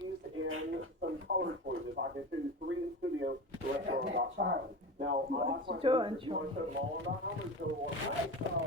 these in some color choices. I can show you 3 in studio, the rest are on .com. Now, What you doing, you want to show them all on .com or show them all on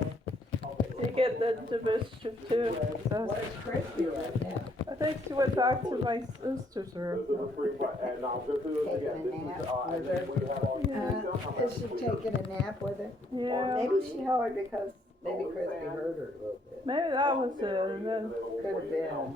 You get the mischief too. So It's crispy right now. I think she went back to my sister's room. Those are the 3, and I'll go through those again. This is, and then we have our Is she taking a nap with her? Yeah. Maybe she hollered because maybe Crispy hurt her a little bit. Maybe that was it. And then Could have been.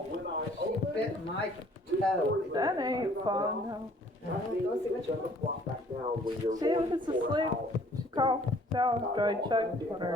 She bit my toe. that ain't fun. No. Go see what you want. She was asleep. She called Sally after I checked on her.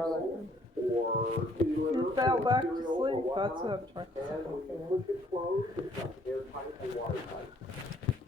She fell back to sleep. That's what I'm trying to say. And when you push it closed, it's got airtight and watertight.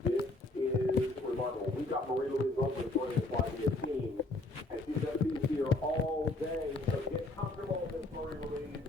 This is remarkable. We've got Marie Louise Russell joining us live via Teams, and she's going to be here all day. So get comfortable, Miss Marie Louise.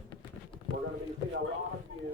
We're going to be seeing a lot of you.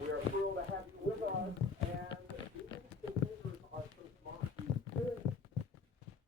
We are thrilled to have you with us, and these computers are so smart.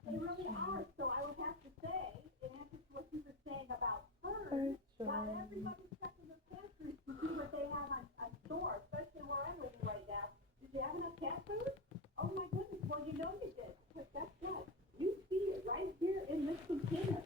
They really are. So I would have to say, in answer to what you were saying about birds, not everybody's checking the pantries to see what they have on store, especially where I'm living right now. Did you have enough cat food? Oh my goodness, well you know you did, because guess what? You see it right here in this container.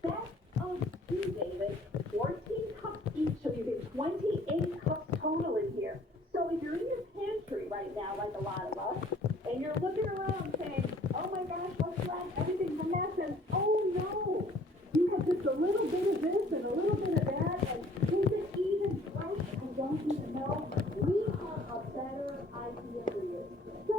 That's of 2, David. 14 cups each, so you get 28 cups total in here. So if you're in your pantry right now, like a lot of us, and you're looking around saying, oh my gosh, what's left? Everything's a mess, and oh no! You have just a little bit of this and a little bit of that, and is it even fresh? I don't even know. We have a better idea for you. So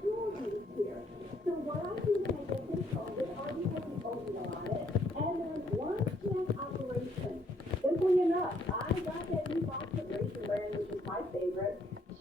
2 of these here. So what I do when I get this folded, I'll be putting oatmeal on it, and then 1 can operation. Simply enough, I got that new box of Raisin Bran, which is my favorite.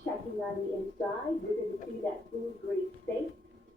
Checking on the inside, you're going to see that food grade steak.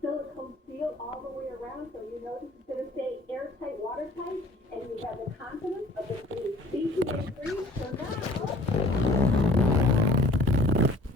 Silicone seal all the way around, so you know this is going to stay airtight, watertight, and you have the confidence of the food BPA free. So now,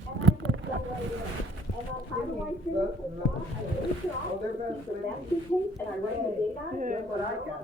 and I just go right in. And on how do I finish this off? I finish it off with a piece of masking tape, and I write the date on it. Look what I got.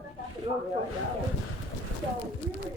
So really,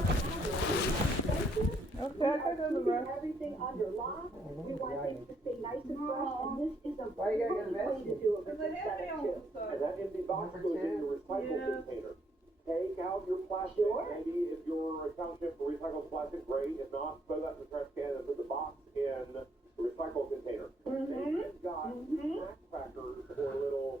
Okay, I go to the rest. everything under lock. We want things to stay nice and fresh, and this is a Why you great gotta get way to do it with this setup too. And that empty box goes in your recycle container. Take out your plastic. Sure. Maybe if your township recycles plastic, great. If not, throw that in the trash can and put the box in the recycle container. They've got snack crackers or little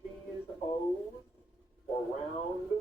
cheese O's or round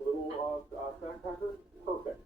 little snack crackers. Perfect.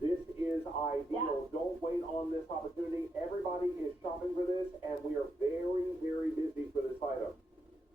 This is ideal. Yeah. Don't wait on this opportunity. Everybody is shopping for this, and we are very, very busy for this item.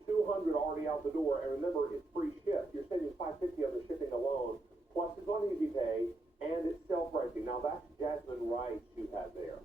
200 already out the door, and remember, it's free ship. You're saving $5.50 on the shipping alone. Plus, it's on Easy Pay, and it's self-pricing. Now, that's jasmine rice you had there.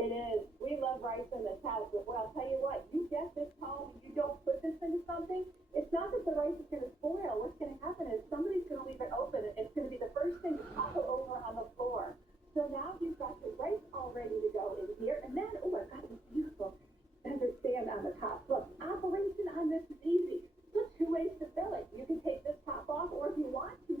It is. We love rice in this house, but well, I'll tell you what, you get this home, you don't put this into something, it's not that the rice is going to spoil. What's going to happen is somebody's going to leave it open, and it's going to be the first thing to topple over on the floor. So now you've got your rice all ready to go in here, and then, oh, I've got this beautiful feather stand on the top. Look, operation on this is easy. Just 2 ways to fill it. You can take this top off, or if you want to,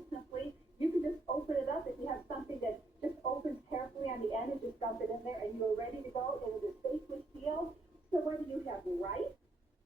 simply, you can just open it up. If you have something that just opens carefully on the end and just dump it in there, and you're ready to go. It is safely sealed. So whether you have rice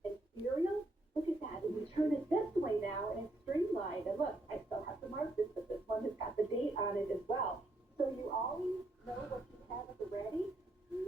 and cereal, look at that. And you turn it this way now, and it's streamlined. And look, I still have to mark this, but this one has got the date on it as well. So you always know what you have at the ready.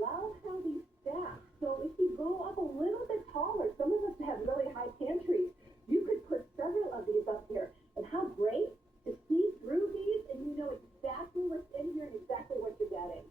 Love how these stack. So if you go up a little bit taller, some of us have really high pantries. You could put several of these up here. And how great to see through these, and you know exactly what's in here and exactly what you're getting.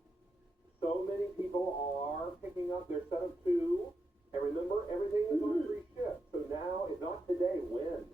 So many people are picking up their set of 2, and remember, everything is on free ship. So now, if not today, when?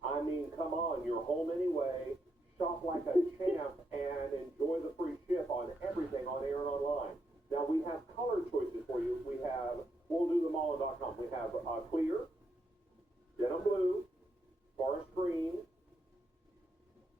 I mean, come on, you're home anyway. Shop like a champ and enjoy the free ship on everything on air and online. Now, we have color choices for you. We have, we'll do them all on .com. We have clear, denim blue, forest green,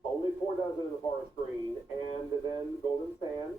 only 4 dozen in the forest green, and then golden sand,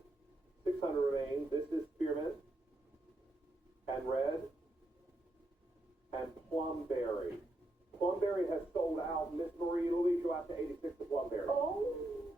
600 remain. This is spearmint, and red, and plumberry. Plumberry has sold out. Miss Marie Louise, you out to 86 of plumberry. Oh,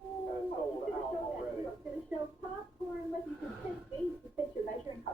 has sold out already. I'm going to show popcorn with you. You can fit these to fit your measuring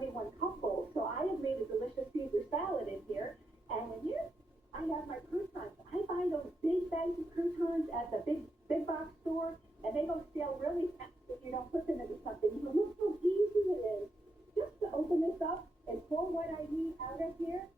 21 cupfuls. So I have made a delicious Caesar salad in here. And in here, I have my croutons. I buy those big bags of croutons at the big box store, and they go stale really fast if you don't put them into something. You look so easy it is just to open this up and pour what I need out of here,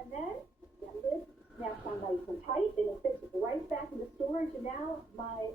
and then the lid snaps on nice and tight, and it fits right back in the storage. And now my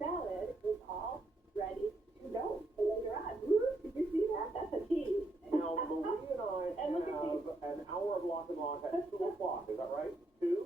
salad is all ready to go for later on. Woo, did you see that? That's a tease. Now, Marie and I And look at have an hour of Lock and Lock at 2 o'clock. Is that right? 2?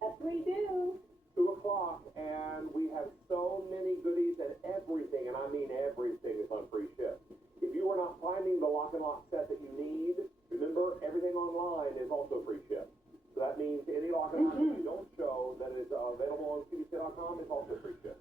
That's what we do. 2 o'clock, and we have so many goodies and everything, and I mean everything is on free ship. If you are not finding the Lock and Lock set that you need, remember, everything online is also free ship. So that means any Lock and Lock that you don't show that is available on QVC.com is also free ship.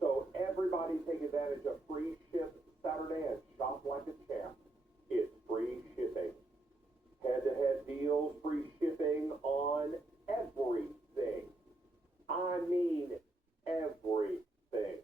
So everybody take advantage of free ship Saturday and shop like a champ. It's free shipping. Head-to-head deals, free shipping on everything. I mean everything.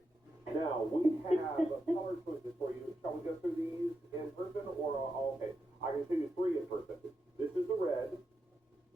Now, we have color choices for you. Shall we go through these in person or, okay, I can show you 3 in person. This is the red,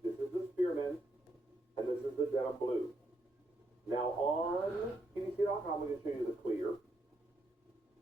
this is the spearmint, and this is the denim blue. Now, on QVC.com, we can show you the clear,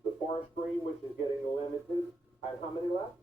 the forest green, which is getting limited. And how many left?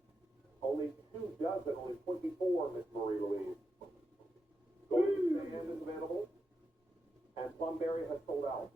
Only 2 dozen, only 24, Miss Marie Louise. Golden sand is available. And plumberry has sold out.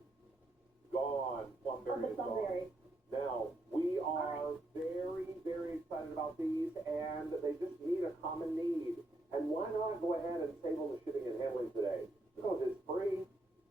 Gone. Plumberry is gone. Now, we are very, very excited about these, and they just meet a common need. And why not go ahead and save on the shipping and handling today? Because it's free.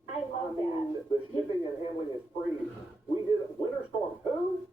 I love that. The shipping and handling is free. We did Winter Storm. Who?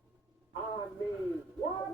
I mean, what?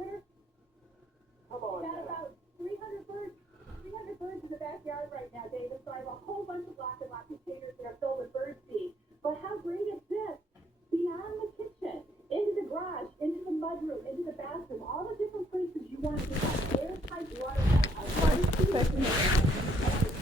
Come on We got now. about 300 birds in the backyard right now, David. So I have a whole bunch of Lock and Lock containers that are filled with bird seed. But how great is this? Beyond the kitchen, into the garage, into the mudroom, into the bathroom, all the different places you want to have airtight water.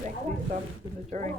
Make these up in the drink.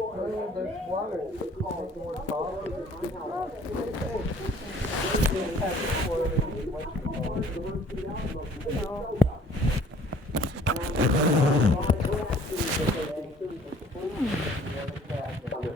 Oh, there's water. It's making more solid.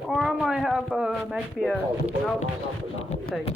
Or I might have maybe a outtake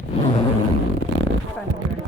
kind of drink.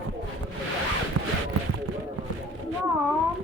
Mom,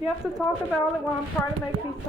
you have to talk about it while I'm trying to make these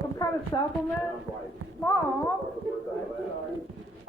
some kind of supplement. Mom,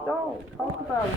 don't talk about it.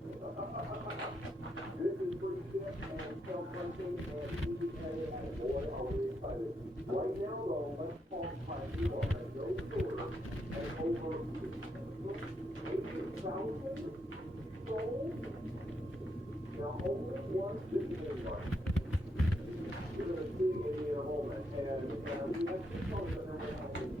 you're going to see in the enrollment. And we have two songs that are happening.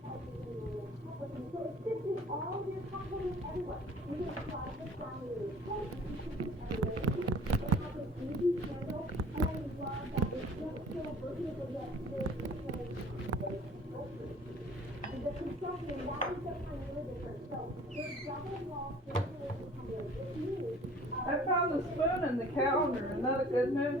I found a spoon in the calendar. Isn't that a good news?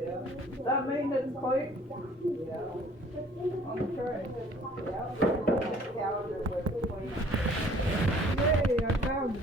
Yeah. Does that mean it's clean? Yeah. On the tray. Calendar with the point. Yay, I found it.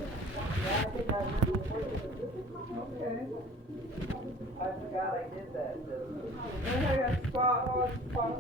Yeah, I think I remember what Okay. I forgot I did that. I had a spot on the spot.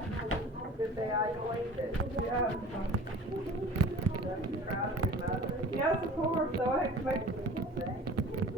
Good day I cleaned it. Yeah. You proud of your mother? Yes, of course, so I had to make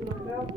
myself.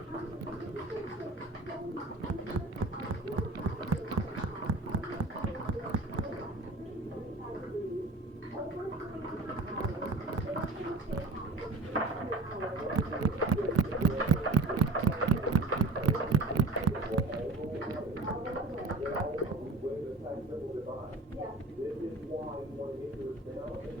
time. Yeah. This is why you want to get yours now. And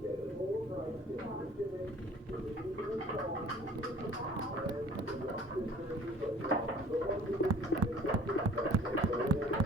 get it full price, get free shipping, get it easy to install, and the option is very good. The one thing that you can do is that you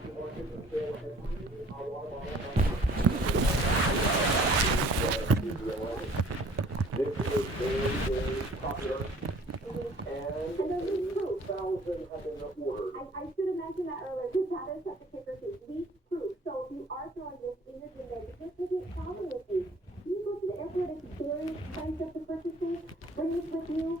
I should have mentioned that earlier, because that is such a kicker too. Leak proof. So if you are throwing this in your bin bag, just take it travel with you. You go to the airport, it's very expensive to purchase things. Bring this with you.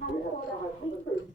Have it sold out. Leak proof.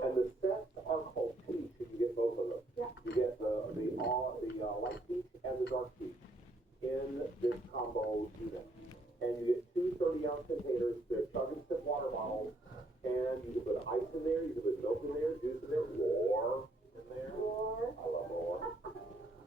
And the sets are called peach, and you get both of them. Yeah. You get the light peach and the dark peach in this combo unit. And you get two 30-ounce containers, they're chug and sip water bottles, and you can put ice in there, you can put milk in there, juice in there, roar in there. Roar. I love roar.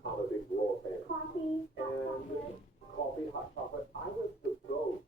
I'm a big roar fan. Coffee. And coffee, hot chocolate. I went to both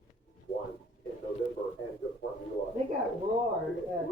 once in November and took formula. They got Roar at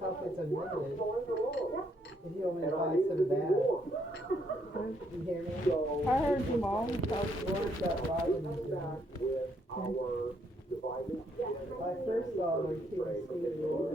Coffees Unlimited. If you want me to buy some of that. You hear me? I heard you, Mom. Roar's got vitamins in it. With our divided. I first saw them on QVC Roar.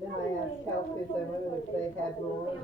Then I asked Coffees Unlimited if they had Roar.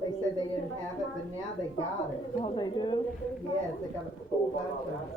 They said they didn't have it, but now they got it. Oh, they do? Yes, they got a whole bunch of it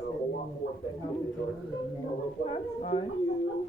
sitting in Coffees Unlimited now. That's nice.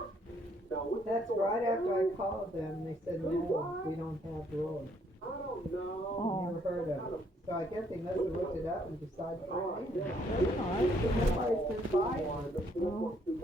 That's right after I called them, they said, no, we don't have Roar. I don't know. Oh, Never heard of it. So I guess they must have looked it up and decided to try it. that's nice. Nobody's been buying it. I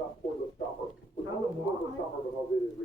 I don't know why.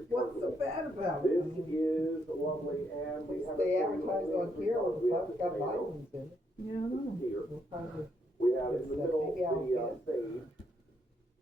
What's so bad about This it? is lovely, and we have. They advertise on here, all the stuff's got vitamins in it. Yeah, I know. Here, What kind of- we have in the middle Maybe I'll the sage,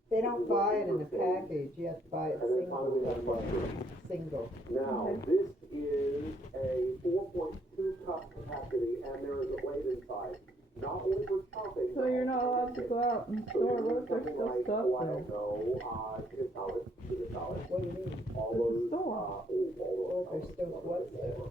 They don't buy it in a package, you have to buy it and then finally we have single. mustard. Single. Now, Okay. this is a 4.2 cup capacity, and there is a blade inside. Not only for chopping. So you're not allowed to go out and So store you're doing what there's something still like, stuff oh, I there. don't know, chicken salad, What do you mean? all There's a those, store. all those. Well, there's still what there?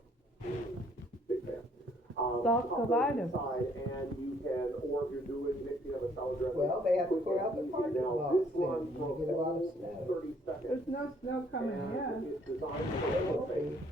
Big fan. Stock Pop of those items. inside, and you can, or if you're doing mixing up a salad dressing. Well, they have to quick clear and out the easy. parking Now, lot this soon, runs when for you get a lot of full snow. 30 seconds. There's no snow coming yet. And it's designed for Will roasting. be.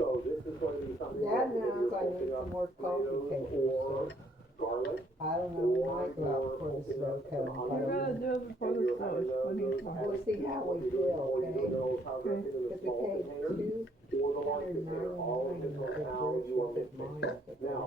So this is going to be something. Dad that knows I you're need cooking some up more coffee tomatoes papers, or so garlic. I don't know, we might go out before the snow comes. You're gonna do it before the snow is plenty of time. We'll see how we feel, okay? Because we paid $299 All in different the how you are groceries at mixing. mine. Now,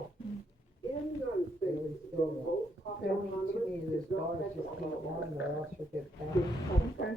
in the United States, the most popular Don't eat too condiment many of is those not bars, just ketchup eat on one the or else you'll get fat. Okay.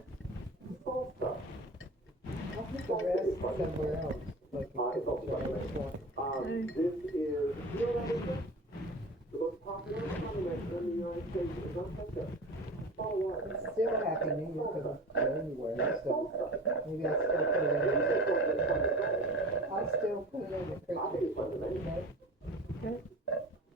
salsa. I'll put the rest somewhere else, like you It's put also the rest. This is, you know what that is? The most popular condiment in the United States is not ketchup. Follow what? Still Happy New Year could have go anywhere, so maybe I still put it in. I still put it in the I think it's fun to make. Christmas.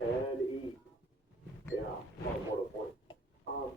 And eat. Yeah, one more to the point.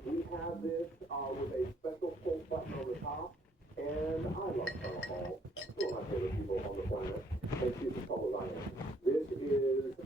We have this with a special pull button on the top, and I love Carol Hall. One of my favorite people on the planet, and she's as tall as I am. This is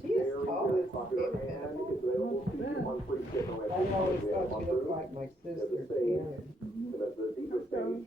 She is very, tall, very it's popular, beautiful. and it's available to you on free shipping. I always thought she looked like my sister, Karen. And that's the deeper stage.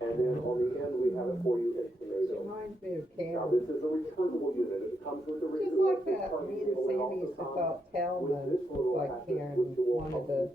And then on the end, we have it for you in tomato. Reminds me of Now, Campbell. this is a returnable unit. It comes with the Just like that, me and Sandy used to thought Talma looked like Karen, one of the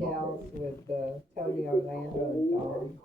gals with Tony Orlando and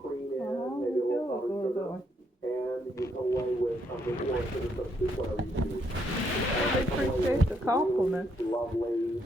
Dawn. And you come away with something more sort of substitute, whatever you choose. I appreciate the compliment. Lovely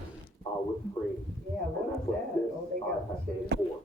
with cream. Yeah, what is that? Oh, they got two.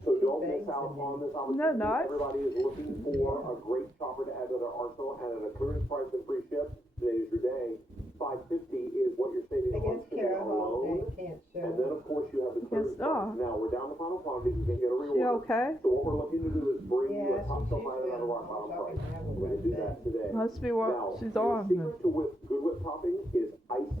So don't miss out on this opportunity. No, nice. Everybody is looking for a great chopper to add to their arsenal, and at a clearance price and free ship, today is your day. $5.50 is what you're saving I on guess shipping Carol alone. can't show. And then, of course, you have the clearance Yes, price. Now, we're down to final quantity. You can get a She reorder. okay? So what we're looking to do is bring you a Yeah, top shelf she's item at a rock bottom price. We're going to do that today. Must be what Now, she's the on. secret to Good Whip topping is ice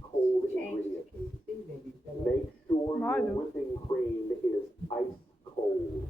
cold ingredients. Make sure I your do. whipping cream is ice cold.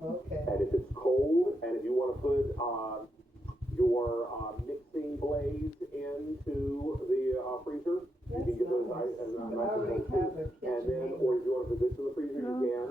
Okay. And if it's cold, and if you want to put your mixing blades into the freezer, you can get those nice and cold too. And then, or if you want to put this in the freezer, you can.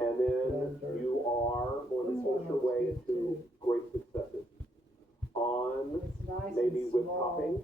And then you are going to push your way to great successes. On maybe with topping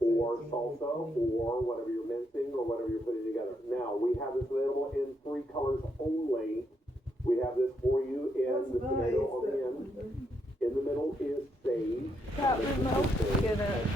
or salsa or whatever you're mincing or whatever you're putting together. Now, we have this available in 3 colors only. We have this for you in the tomato on the end. In the middle is sage. Got me milk in it.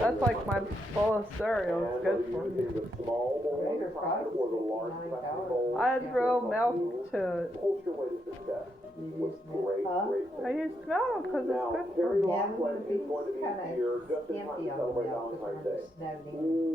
That's like my bowl of cereal. It's good for me. The small bowl on the side or the large plastic bowl. I throw milk to it. Push your way to success with great I use milk because it's Now, good for Terry me. Laughlin is going to be here just in time to celebrate Valentine's Day.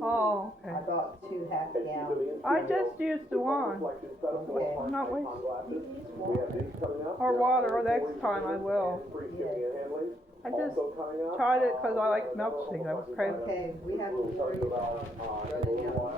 Oh, okay. I bought 2 half And she's gallons. going to be in I studio. just used the wine. Collection set of Okay. Not icon waste. glasses. We have these coming up. Or water, or next time I will. Free shipping and handling. I just Also coming up, tried it because I like milkshakes. I was crazy. Okay, we have to we'll tell worry you about about in a running little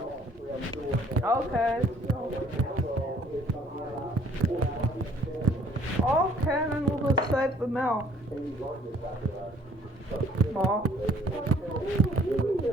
out while. Okay. Okay, then we'll just save the milk. Aw.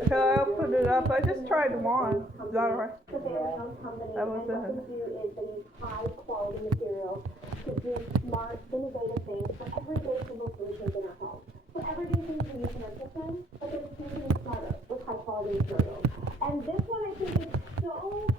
Okay, I opened it up. I just tried one. Is that alright? The family-owned company, That was and what it. they do is they use high-quality materials to do smart, innovative things for everyday simple solutions in our home. For everyday things we use in our kitchen, but they're thinking smarter with high-quality materials. And this one I think is so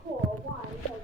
cool. One, because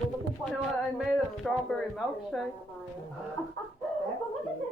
we're looking for. You know what? I made a strawberry milkshake. But look at this.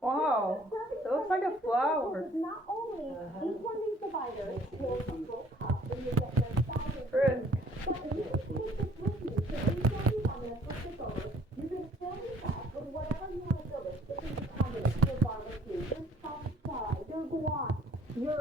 Wow. It looks like a flower. Not only each one of these dividers is a full cup, and you get their thousands. Pretty. But you can take this with you. So anytime you want to flip this over, you can fill this up with whatever you want to fill it. It can be condiments, your barbecue, your salsa, your guac, your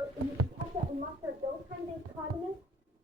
ketchup and mustard, those kinds of condiments.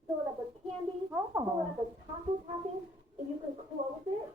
Fill it up with candy, fill it up with taco toppings, and you can close it.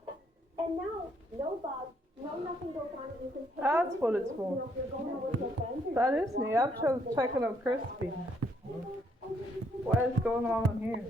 And now, no bugs, no nothing goes on, and you can take That's it what with it's you. for. You know, if you're going out with your friends, or That is neat. I'm just checking on crispy. What is going on here?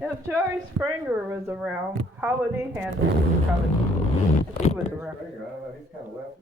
If Jerry Springer was around, how would he handle it coming? If he was around. He's kind of left.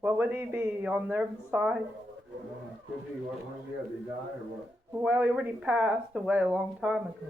What would he be, on their side? Could he, what he had, did he die or what? Well, he already passed away a long time ago.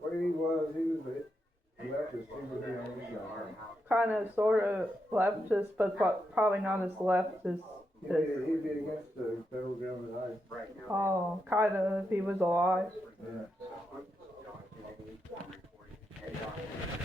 What he was a leftist, he would be on his side. Kind of, sort of leftist, but probably not as left as this. He'd be against the federal government. Oh, kind of, if he was alive. Yeah.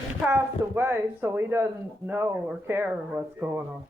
He passed away, so he doesn't know or care what's going on.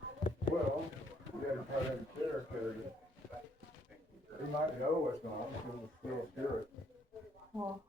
Well, he doesn't probably have a care because he might know what's going on because he's still a spirit. Oh.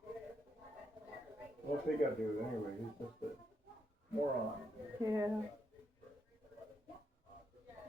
What's he got to do with it anyway? He's just a moron. Yeah.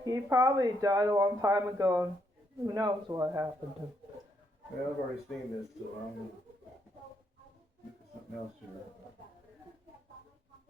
He probably died a long time ago, and who knows what happened to him. Well, I've already seen this, so I'm going to get something else here.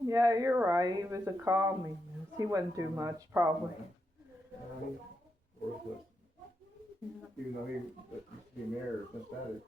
Yeah, you're right. He was a commie. He wouldn't do much, probably. He's worthless. Even though he used to be mayor of Cincinnati.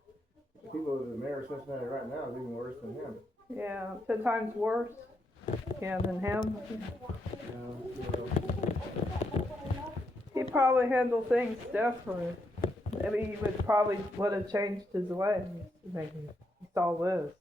The people that are the mayor of Cincinnati right now is even worse than him. Yeah, 10 times worse. Yeah, than him. He probably handled things different. Maybe he would have changed his ways. Maybe he saw this.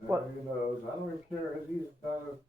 What? Who knows? I don't even care if he's done it.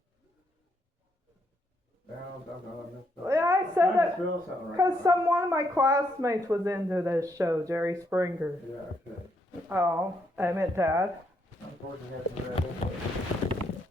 Yeah, I said that because one of my classmates was into this show, Jerry Springer. Yeah, okay. Oh, I meant Dad.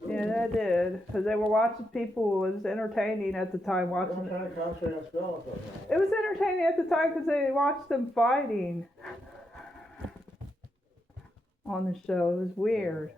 Yeah, I did. Because they were watching people. It was entertaining at the time watching it. It was entertaining at the time because they watched them fighting on the show. It was weird.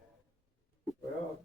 Well,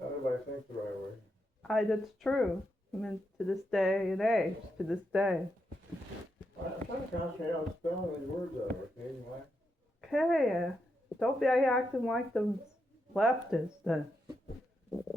not everybody thinks the right way. That's true. I mean, to this day and age, to this day. I'm trying to concentrate on spelling these words over, okay? Okay, don't be acting like them leftists then.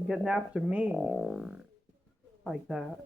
Getting after me like that.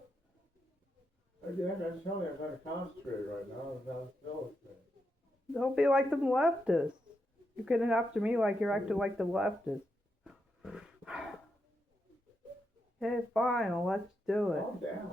I'm telling you, I'm trying to concentrate right now. I'm not spelling things. Don't be like them leftists. You're getting after me like you're acting like the leftists. Okay, fine, I'll let you do it. Calm down.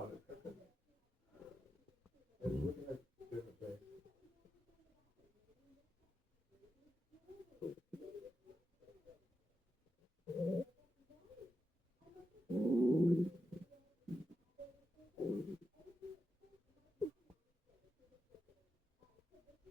It's looking at different things.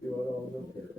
You want to look here?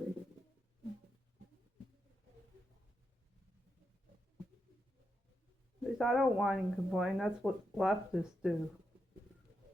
I don't whine and complain. That's what leftists do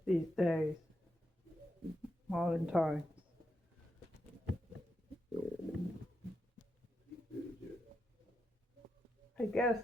these days, modern times. I guess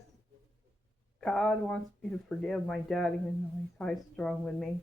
God wants me to forgive my dad even though he's high-strung with me.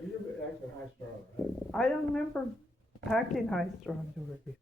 You're acting high-strung, right? I don't remember acting high-strung with you.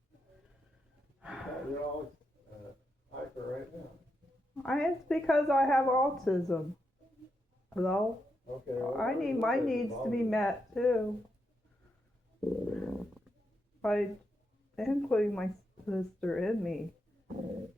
You're all hyper right now. It's because I have autism. Hello? Okay. Well, I need my needs to be met too. By including my sister and me.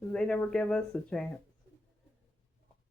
They never give us a chance.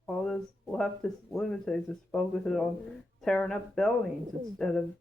All those leftist lunatics just focusing on tearing up buildings instead of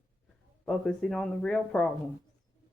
focusing on the real problems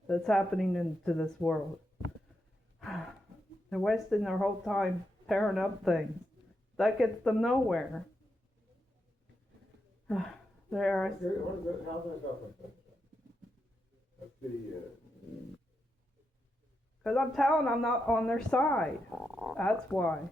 that's happening into this world. They're wasting their whole time tearing up things. That gets them nowhere. How's that helping? Let's see. Because I'm telling them I'm not on their side. That's why.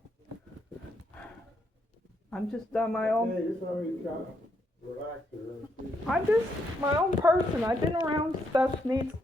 I'm just on my own. Hey, just let me kind of relax here. I'm just my own person. I've been around special needs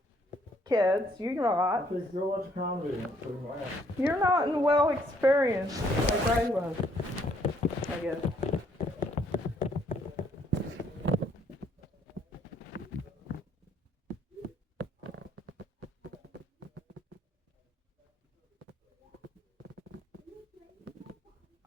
kids. You're not. I think go watch comedy and put them laugh. You're not well experienced like I was, I guess.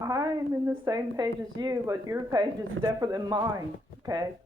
I'm in the same page as you, but your page is different than mine, okay?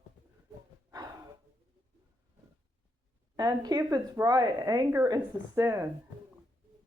And Cupid's right, anger is the sin.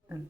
And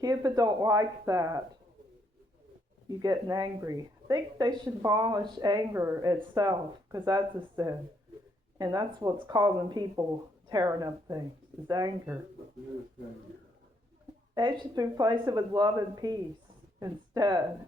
Cupid don't like that. You getting angry. I think they should abolish anger itself, because that's a sin. And that's what's causing people tearing up things, is anger. They should replace it with love and peace instead.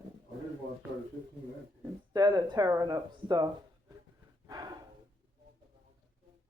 Instead of tearing up stuff.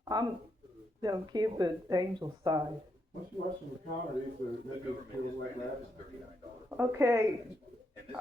I'm on Cupid angel side. Once you watch some comedy, so maybe feel like that. Okay,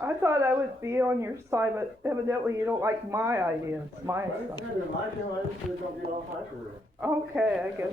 I thought I would be on your side, but evidently you don't like my ideas, my stuff. I didn't like him, I just don't get off hyper. Okay, I guess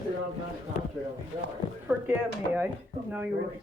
forgive me, I didn't know you were.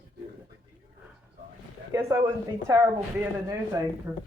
Guess I wouldn't be terrible being a news anchor.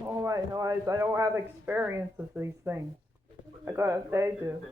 All right, I don't have experience with these things. I got what they do. Yeah,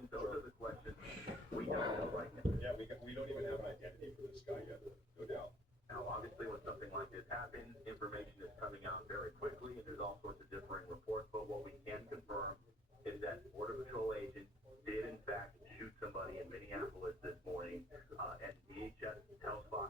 we don't even have an identity for this guy yet, no doubt. Now, obviously, when something like this happens, information is coming out very quickly, and there's all sorts of differing reports. But what we can confirm is that Border Patrol agents did, in fact, shoot somebody in Minneapolis this morning, and DHS tells Fox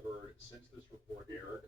also heard since this report aired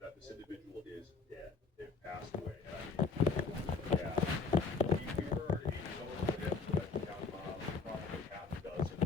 that this individual is dead. They've passed away. And I mean, yeah. We heard a total of that count probably half a dozen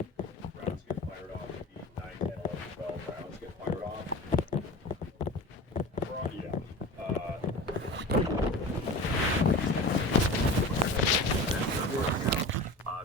rounds get fired off. Maybe 9, 10, 11, 12 rounds get fired off.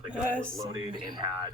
The gun was loaded and had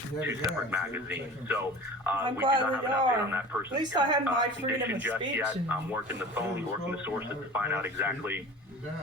two separate magazines. So I'm we do not glad have we an update are. on that person's At least I had my freedom condition of just speech. yet. I'm working the phones, working the sources to find out exactly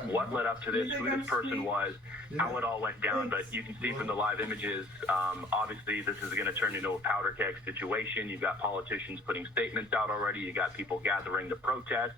what led up to this, who this person was, how it all went down. But you can see from the live images, obviously this is going to turn into a powder keg situation. You've got politicians putting statements out already. You got people gathering to protest.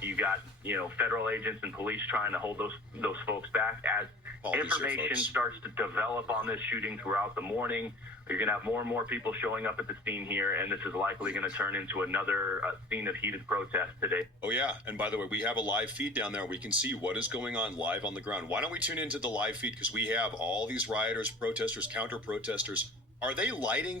You got, you know, federal agents and police trying to hold those folks back. As information starts to develop on this shooting throughout the morning, you're going to have more and more people showing up at the scene here, and this is likely going to turn into another scene of heated protest today. Oh, yeah. And by the way, we have a live feed down there. We can see what is going on live on the ground. Why don't we tune into the live feed? Because we have all these rioters, protesters, counter-protesters. Are they lighting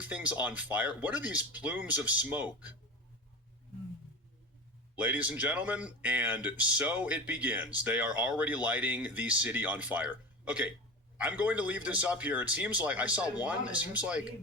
things on fire? What are these plumes of smoke? Ladies and gentlemen, and so it begins. They are already lighting the city on fire. Okay, I'm going to leave this up here. It seems like I saw one. It seems like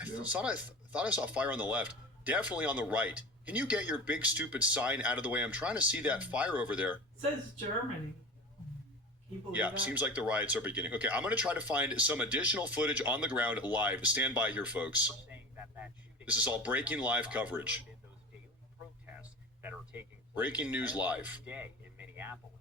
I thought I saw fire on the left. Definitely on the right. Can you get your big stupid sign out of the way? I'm trying to see that fire over there. It says Germany. Yeah, seems like the riots are beginning. Okay, I'm going to try to find some additional footage on the ground live. Stand by here, folks. This is all breaking live coverage. Breaking news live. In Minneapolis.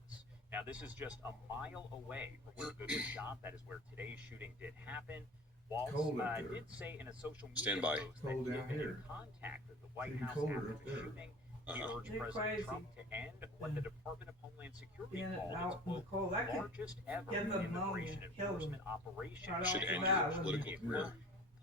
Now, this is just a mile away from where Goodwood shot. That is where today's shooting did happen. Waltz did say in a social media post that he had been in contact with the White House after the shooting. He urged President Trump to end what the Department of Homeland Security called its, quote, largest ever immigration enforcement operation. Should end your political career.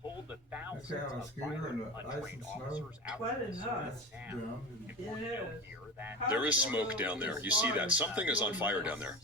Pulled the thousands of violent, untrained officers out of the now. There is smoke down there. You see that? Something is on fire down there.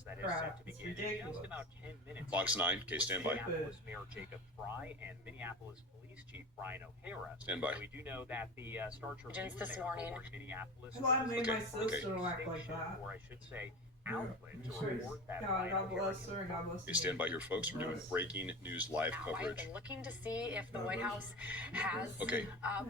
Fox 9, okay, stand by. Minneapolis Mayor Jacob Fry and Minneapolis Police Chief Brian O'Hara. Stand by. We do know that the Star Tribune this morning. Minneapolis. Well, I made my sister act like that. Or I should say, outlet to report that. God bless her and God bless Okay, stand by here, folks. We're doing breaking news live coverage. I've been looking to see if the White House has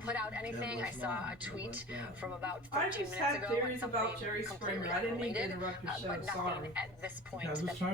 put out anything. I saw a tweet from about 13 minutes ago when something completely unrelated, but nothing at this point.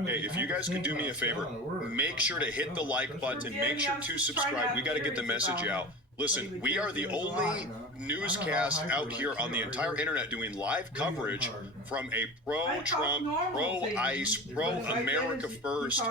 Hey, if you guys could do me a favor, make sure to hit the like button. Make sure to subscribe. We got to get the message out. Listen, we are the only newscast out here on the entire internet doing live coverage from a pro-Trump, pro-ICE, pro-America first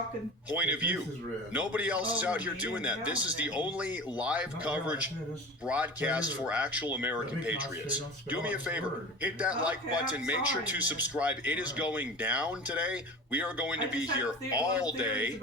point of view. Nobody else is out here doing that. This is the only live coverage broadcast for actual American patriots. Do me a favor, hit that like button, make sure to subscribe. It is going down today. We are going to be here all day.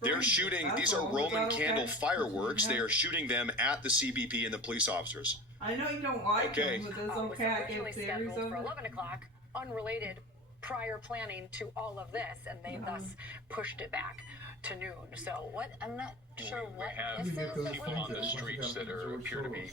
They're shooting, these are Roman candle fireworks. They are shooting them at the CBP and the police officers. I know you don't like them, but it's okay. I gave theories of for 11 o'clock, unrelated prior planning to all of this, and they thus pushed it back to noon. So what? I'm not sure what this is. We have people on the streets that appear to be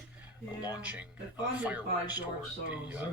launching fireworks towards the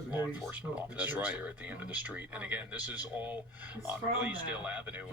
law enforcement officers there at the end of the street. And again, this is all on Blaisdell Avenue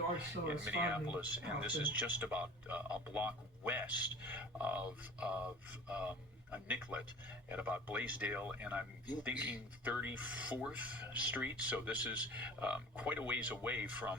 in Minneapolis, and this is just about a block west of Nicollet at about Blaisdell, and I'm thinking 34th Street. So this is quite a ways away from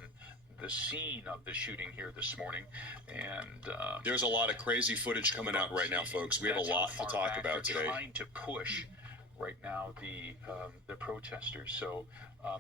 the scene of the shooting here this morning. And there's a lot of crazy footage coming out right now, folks. We have a lot to talk about today. Trying to push right now the protesters. So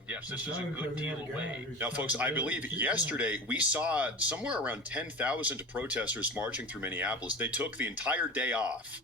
yes, this is a good deal away. Now, folks, I believe yesterday we saw somewhere around 10,000 protesters marching through Minneapolis. They took the entire day off.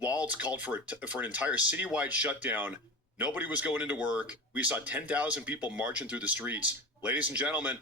Waltz called for an entire citywide shutdown. Nobody was going into work. We saw 10,000 people marching through the streets. Ladies and gentlemen,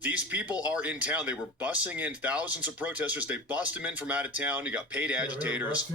these people are in town. They were busing in thousands of protesters. They bust them in from out of town. You got paid agitators.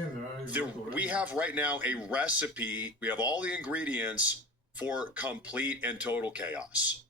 We have right now a recipe. We have all the ingredients for complete and total chaos.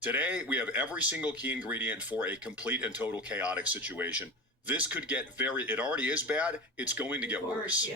Today, we have every single key ingredient for a complete and total chaotic situation. This could get it already is bad. It's going to get worse.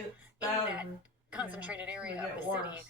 that concentrated area of the city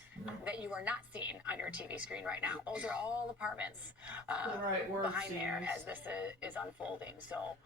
that you are not seeing on your TV screen right now. Those are all apartments behind there as this is unfolding. So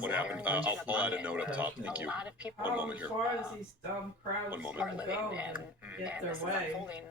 what happened? I'll add a note up top. Thank you. A lot of people One moment here. As far as these dumb crowds One moment. are living and get this their is way. unfolding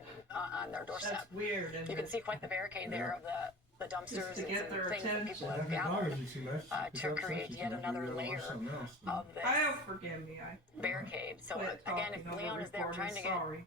on their doorstep. That's weird. And You can see quite the barricade there of the dumpsters to and get some their things that attention. people have gathered to create yet another layer of this forgive me. barricade. So quit again, talking if over Leon is there recording, trying to get sorry.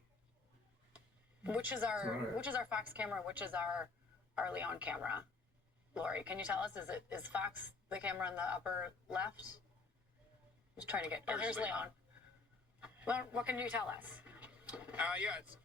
which is our Fox camera, which is our Leon camera. Lori, can you tell us, is Fox the camera in the upper left? Just trying to get. Oh, there's Leon. Well, what can you tell us? Yes.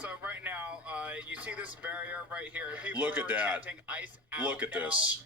So right now, you see this barrier right here. People Look at are that. chanting ICE out Look at now. this.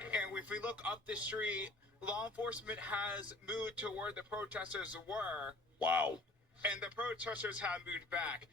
And if we look up the street, law enforcement has moved to where the protesters were, Wow. and the protesters have moved back.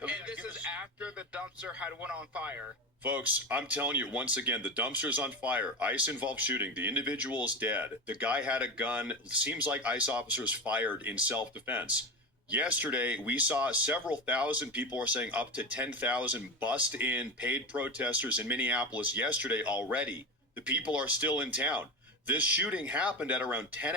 And this is after the dumpster had went on fire. Folks, I'm telling you, once again, the dumpster's on fire. ICE involved shooting. The individual is dead. The guy had a gun. Seems like ICE officers fired in self-defense. Yesterday, we saw several thousand, people are saying up to 10,000 bust in paid protesters in Minneapolis yesterday already. The people are still in town. This shooting happened at around 10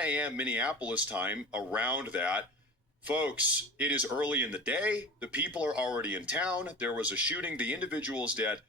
a.m. Minneapolis time, around that. Folks, it is early in the day. The people are already in town. There was a shooting. The individual is dead.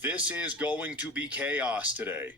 This is going to be chaos today.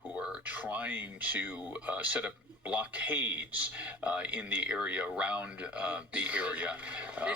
Who are trying to set up blockades in the area around the area,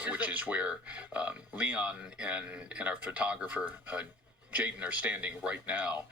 which is where Leon and our photographer Jaden are standing right now.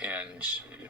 And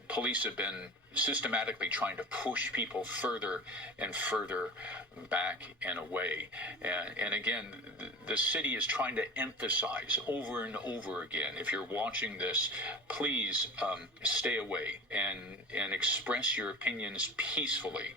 police have been systematically trying to push people further and further back and away. And again, the city is trying to emphasize over and over again, if you're watching this, please stay away and express your opinions peacefully.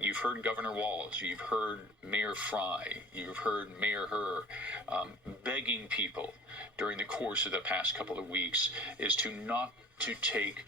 You've heard Governor Walz, you've heard Mayor Fry, you've heard Mayor Herr begging people during the course of the past couple of weeks is to not to take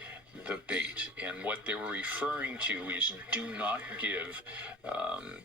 the bait. And what they were referring to is do not give,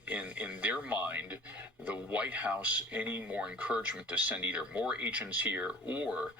in their mind, the White House any more encouragement to send either more agents here or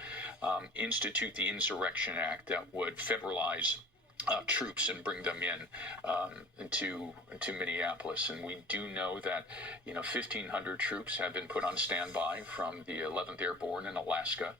institute the Insurrection Act that would federalize troops and bring them in to Minneapolis. And we do know that 1,500 troops have been put on standby from the 11th Airborne in Alaska.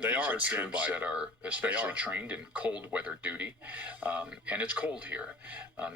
They are on troops standby. that are especially trained in cold weather duty, and it's cold here,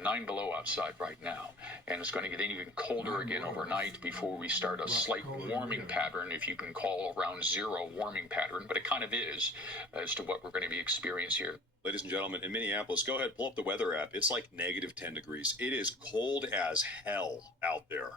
9 below outside right now, and it's going to get even colder again overnight before we start a slight warming pattern, if you can call around zero warming pattern, but it kind of is as to what we're going to be experiencing here. Ladies and gentlemen, in Minneapolis, go ahead, pull up the weather app. It's like negative 10 degrees. It is cold as hell out there.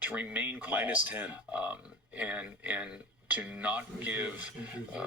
To remain calm. Minus 10. And to not give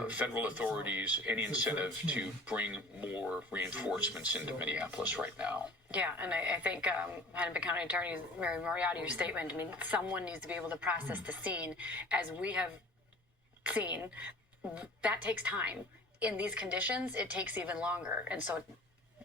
federal authorities any incentive to bring more reinforcements into Minneapolis right now. Yeah, and I think Hennepin County Attorney Mary Moriarty, your statement, I mean, someone needs to be able to process the scene. As we have seen, that takes time. In these conditions, it takes even longer. And so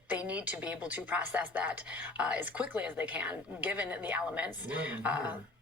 they need to be able to process that as quickly as they can, given the elements.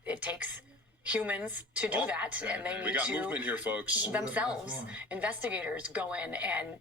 It takes humans to do that, and they need to movement here, folks. Themselves, investigators, go in and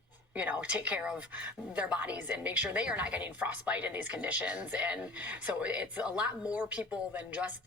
take care of their bodies and make sure they are not getting frostbite in these conditions. And so it's a lot more people than just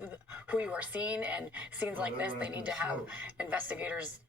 who you are seeing. And scenes like this, they need to have investigators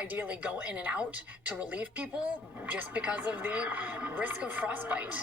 ideally go in and out to relieve people, just because of the risk of frostbite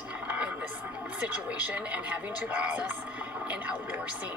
in this situation and having to process an outdoor scene.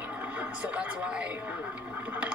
So that's why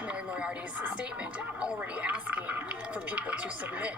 Mary Moriarty's statement, already asking for people to submit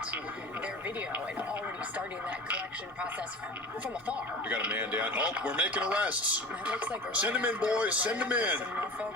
their video and already starting that collection process from afar. We got a man down. Oh, we're making arrests. It looks like send them in, boys. Send them in.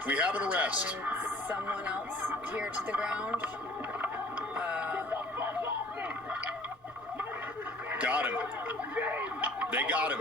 We have an arrest. Someone else here to the ground. Got him. They got him.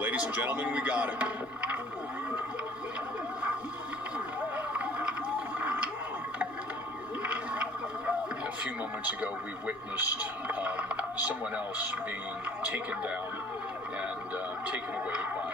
Ladies and gentlemen, we got him. A few moments ago, we witnessed someone else being taken down and taken away by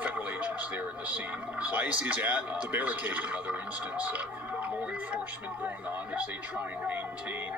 federal agents there in the scene. So, ICE is at the barricade. This is just another instance of more enforcement going on as they try and maintain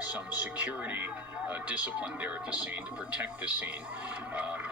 some security discipline there at the scene to protect the scene.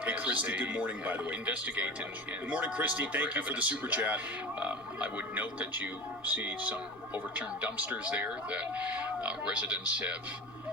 Hey, Christy, good morning, by the way. Investigate good morning, Christy. Thank you for the super chat. I would note that you see some overturned dumpsters there that residents have.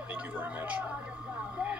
Thank you very much.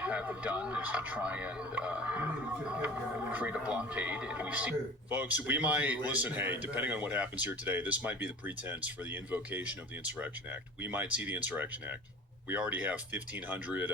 Have done is to try and create a blockade, and we see. Folks, we might listen. Hey, depending on what happens here today, this might be the pretense for the invocation of the Insurrection Act. We might see the Insurrection Act. We already have 1,500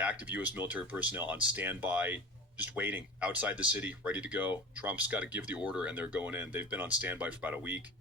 active U.S. military personnel on standby, just waiting outside the city, ready to go. Trump's got to give the order, and they're going in. They've been on standby for about a week.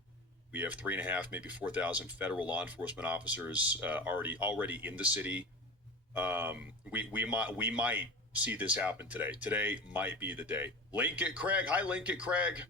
We have 3,500, maybe 4,000 federal law enforcement officers already in the city. We might see this happen today. Today might be the day. Link it, Craig. Hi, Link it, Craig.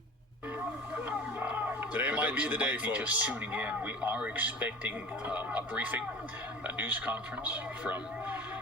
Today might be the day, folks. Just tuning in, we are expecting a briefing, a news conference from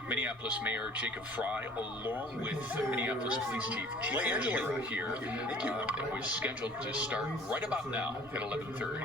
Minneapolis Mayor Jacob Fry, along with Minneapolis Police Chief Angela here. It was scheduled to start right about now at 11:30.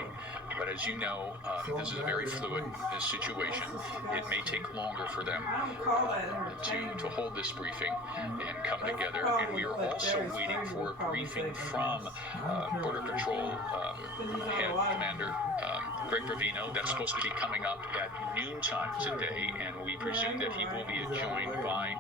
But as you know, this is a very fluid situation. It may take longer for them to hold this briefing and come together. And we are also waiting for a briefing from Border Patrol Head Commander Greg Bravino. That's supposed to be coming up at noontime today, and we presume that he will be joined by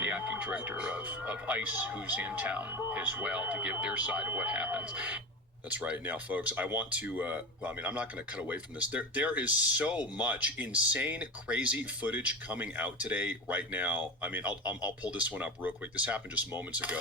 the acting director of ICE, who's in town as well, to give their side of what happens. That's right. Now, folks, I want to, I'm not going to cut away from this. There is so much insane, crazy footage coming out today, right now. I mean, I'll pull this one up real quick. This happened just moments ago.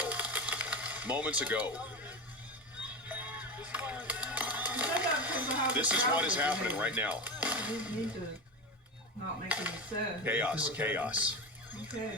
This is what is happening right now. We need to not make any sense. Chaos. Okay.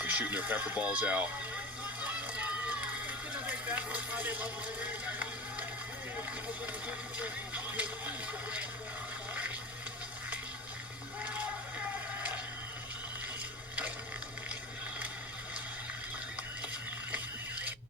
They're shooting their pepper balls out.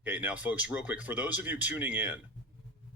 Okay, now, folks, real quick, for those of you tuning in,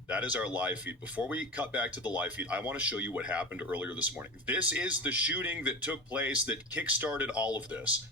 that is our live feed. Before we cut back to the live feed, I want to show you what happened earlier this morning. This is the shooting that took place that kickstarted all of this.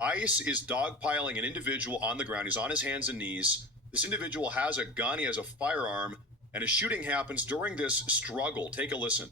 ICE is dogpiling an individual on the ground. He's on his hands and knees. This individual has a gun. He has a firearm. And a shooting happens during this struggle. Take a listen.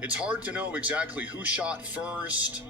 It's hard to know exactly who shot first.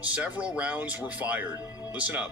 Several rounds were fired. Listen up.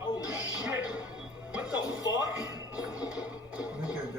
Oh shit! What the fuck?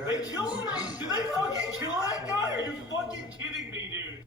They killed him? Did they fucking kill that guy? Are you fucking kidding me, dude?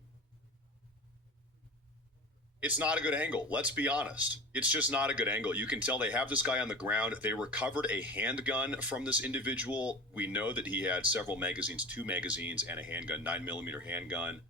It's not a good angle. Let's be honest. It's just not a good angle. You can tell they have this guy on the ground. They recovered a handgun from this individual. We know that he had several magazines, 2 magazines and a handgun, 9mm handgun.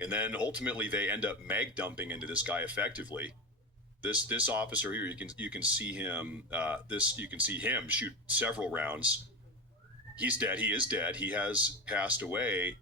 And then ultimately they end up mag dumping into this guy effectively. This officer here, you can see him. You can see him shoot several rounds. He's dead. He is dead. He has passed away.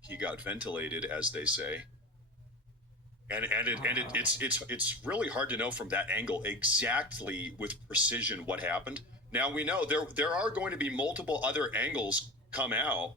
He got ventilated, as they say. And it's really hard to know from that angle exactly with precision what happened. Now we know there are going to be multiple other angles come out.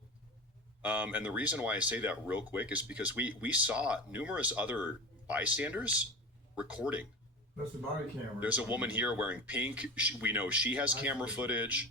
And the reason why I say that real quick is because we saw numerous other bystanders recording. That's the body camera. There's a woman here wearing pink. We know she has camera footage.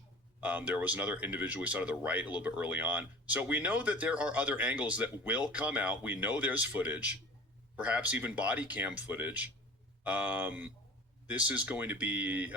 There was another individual we saw to the right a little bit early on. So we know that there are other angles that will come out. We know there's footage, perhaps even body cam footage. This is going to be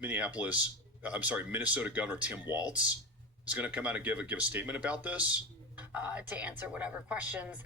Minnesota Governor Tim Walz is going to come out and give a statement about this. to answer whatever questions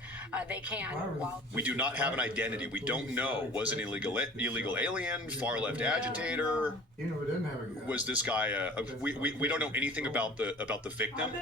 they can. While we do not have an identity. We don't know. Was an illegal alien, far left agitator? Was this guy? We don't know anything about the victim.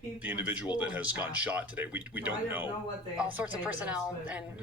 The individual that has gotten shot today. We don't know. All sorts of personnel and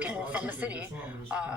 people from the city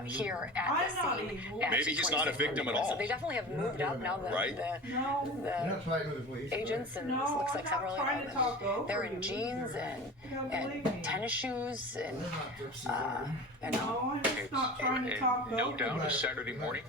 here at the scene. Maybe he's not a victim at all. So they definitely have moved up now. The agents, and this looks like several of them. They're in jeans and tennis shoes and no doubt a Saturday morning,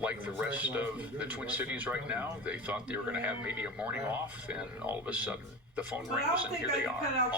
like the rest of the Twin Cities right now. They thought they were going to have maybe a morning off, and all of a sudden the phone rings, and here they are.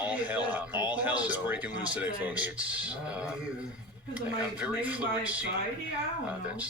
All hell is breaking loose today, folks. It's a very fluid scene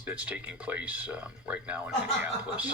that's taking place right now in Minneapolis. As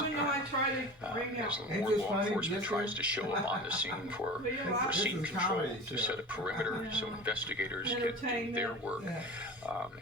more law enforcement tries to show up on the scene for scene control, to set a perimeter so investigators can do their work.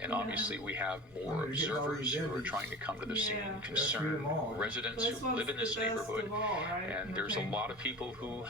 And obviously we have more observers who are trying to come to the scene, concerned residents who live in this neighborhood, and there's a lot of people who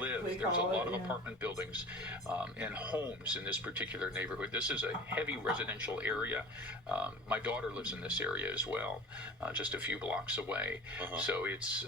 live. There's a lot of apartment buildings and homes in this particular neighborhood. This is a heavy residential area. My daughter lives in this area as well, just a few blocks away. So it's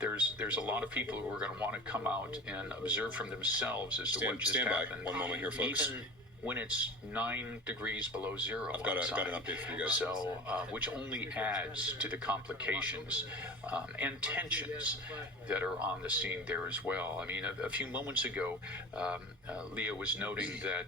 there's a lot of people who are going to want to come out and observe from themselves as to what just happened. One moment here, folks. Even when it's 9 degrees below zero I've got an update for you guys. So, which only adds to the complications and tensions that are on the scene there as well. I mean, a few moments ago, Leah was noting that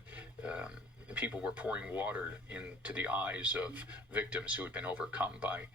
people were pouring water into the eyes of victims who had been overcome by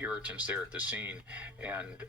irritants there at the scene. And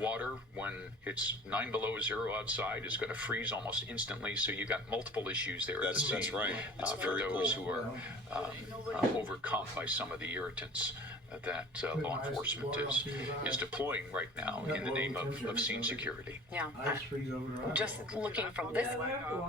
water, when it's 9 below zero outside, is going to freeze almost instantly. So you've got multiple issues there at the scene. That's right. It's for those who are overcome by some of the irritants that law enforcement is deploying right now in the name of scene security. Yeah. Just looking from this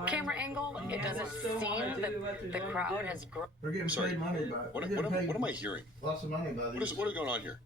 camera angle, it doesn't seem that the crowd has grown. We're getting Sorry. paid money, but What am I hearing? Lots of money, buddy. What is going on here?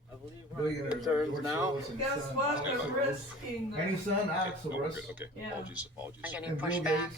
Billionaires now. Guess what? They're risking. Any son outsource. Okay. Yeah. Apologies. And getting pushed back,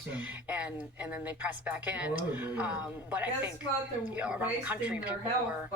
and then they press back in. But I think around the country, people were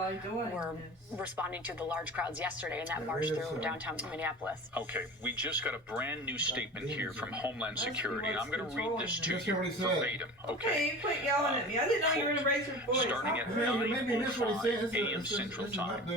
responding to the large crowds yesterday, and that marched through downtown Minneapolis. Okay, we just got a brand new statement here from Homeland Security, and I'm going to read this to you verbatim. Okay, you quit yelling at me. I didn't know you were going to raise your voice. Starting at 9:05 a.m. Central Time,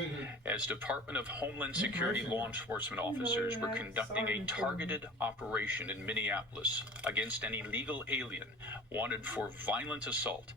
as Department of Homeland Security law enforcement officers were conducting a targeted operation in Minneapolis against an illegal alien wanted for violent assault,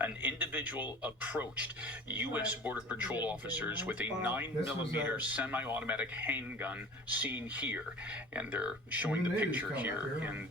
an individual approached U.S. Border Patrol officers with a 9mm semi-automatic handgun seen here, and they're showing the picture here in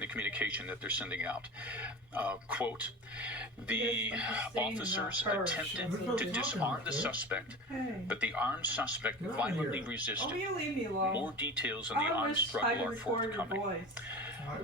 the communication that they're sending out. Quote, the officers attempted to disarm the suspect, but the armed suspect violently resisted. More details on the armed struggle are forthcoming.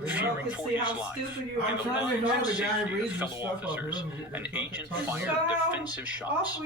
Fearing for his life, and the lives and safety of fellow officers, an agent fired defensive shots.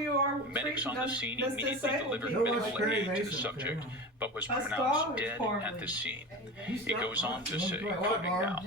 Medics on the scene immediately delivered medical aid to the subject, but was pronounced dead at the scene. It goes on to say, quoting now,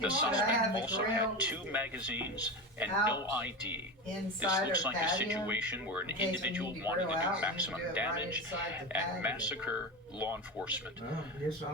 the suspect also had 2 magazines and no ID. This looks like a situation where an individual wanted to do maximum damage and massacre law enforcement.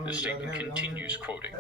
The statement continues, quoting,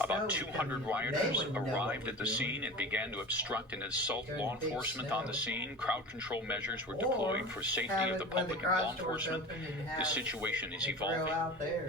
about 200 rioters arrived at the scene and began to obstruct and assault law enforcement on the scene. Crowd control measures were deployed for safety of the public and law enforcement. The situation is evolving,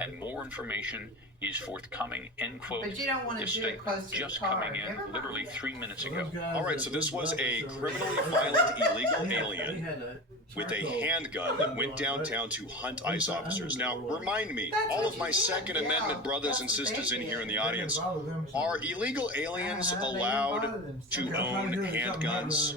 and more information is forthcoming, end quote. But you don't want to This do it close statement to just your car. coming in literally 3 minutes ago. All right, so this was a criminally violent illegal alien with a handgun that went downtown to hunt ICE officers. Now, remind me, all of my Second Amendment brothers and sisters in here in the audience, are illegal aliens allowed to own handguns?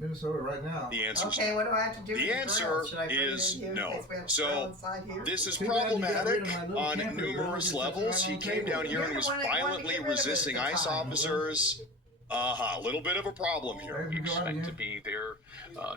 Minnesota right now. The answer is Okay, what do I have to do? The answer is no. So this is problematic on numerous levels. He came down here and was violently resisting ICE officers. A little bit of a problem here. We expect to be there,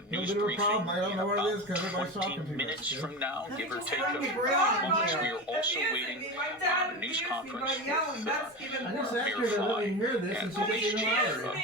news briefing in about 20 minutes from now, give or take a few moments. We are also waiting on a news conference with Mayor Fry and Police Chief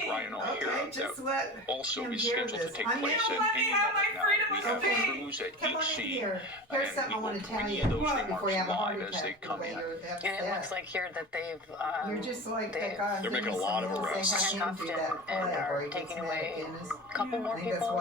Brian O'Hara that also is scheduled to take place at any moment now. We have crews at each scene, and we will bring you those remarks live as they come in. And it looks like here that they've You're just like they're making a lot of arrests. handcuffed and are taking away a couple more people.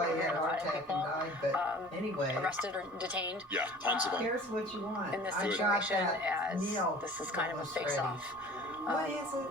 Arrested or detained. Yeah, tons of them. Here's what you want. In this situation, as this is kind of a face-off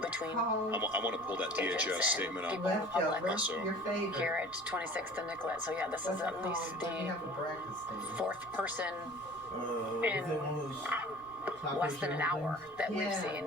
between. I want to pull that DHS statement up. People in the public Also, here at 26th and Nicollet. So yeah, this is at least the fourth person in less than an hour that we've seen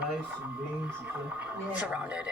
rice and beans and stuff. surrounded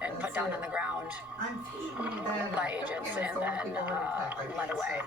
and put down on the ground by agents and then led away.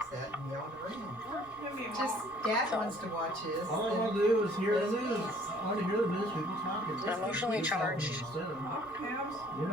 Just Dad wants to watch his. All I want to do is hear the news. I want to hear the news people talking. An emotionally charged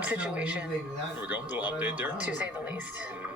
situation. There we go. Little update there. To say the least.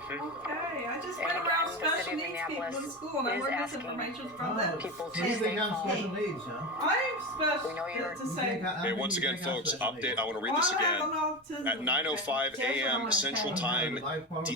Okay, I just And been around again, the special city of needs people Minneapolis in school, and I is learned this asking information from them. people So to you stay think I'm calm. special needs, huh? I'm special. We know you're- to say. Hey, once again, folks, update. I want to read this again. At 9:05 a.m. Central Time,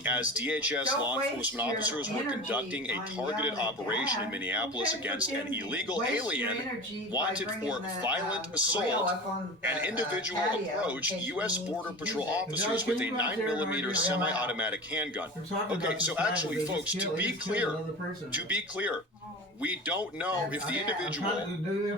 as DHS law enforcement officers were conducting a targeted operation in Minneapolis against an illegal alien wanted for violent assault, an individual approached U.S. Border Patrol officers with a 9mm semi-automatic handgun. Okay, so actually, folks, to be clear, we don't know if the individual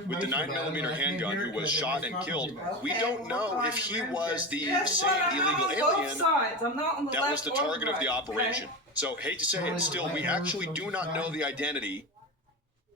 with the 9mm handgun who was shot and killed, we don't know if he was the same illegal alien that was the target of the operation. So, hate to say it, still, we actually do not know the identity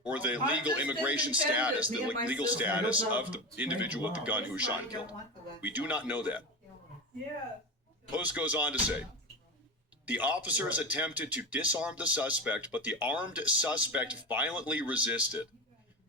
or the legal immigration status, the legal status of the individual with the gun who was shot and killed. We do not know that. Post goes on to say, the officers attempted to disarm the suspect, but the armed suspect violently resisted.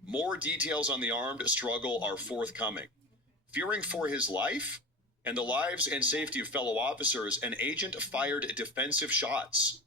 More details on the armed struggle are forthcoming. Fearing for his life and the lives and safety of fellow officers, an agent fired defensive shots.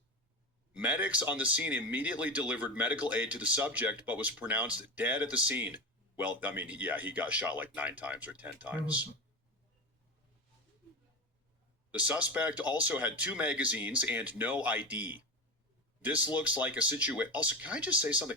Medics on the scene immediately delivered medical aid to the subject, but was pronounced dead at the scene. Well, I mean, yeah, he got shot like 9 times or 10 times. The suspect also had 2 magazines and no ID. This looks like a situation. Also, can I just say something?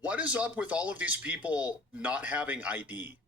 What is up with all of these people not having ID?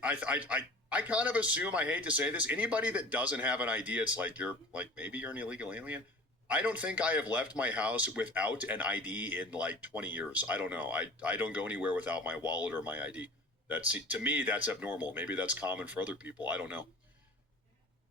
I kind of assume, I hate to say this, anybody that doesn't have an ID, it's like maybe you're an illegal alien. I don't think I have left my house without an ID in like 20 years. I don't know. I don't go anywhere without my wallet or my ID. To me, that's abnormal. Maybe that's common for other people. I don't know.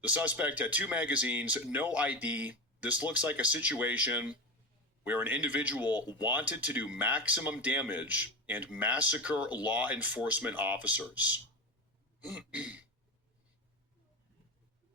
The suspect had 2 magazines, no ID. This looks like a situation where an individual wanted to do maximum damage and massacre law enforcement officers.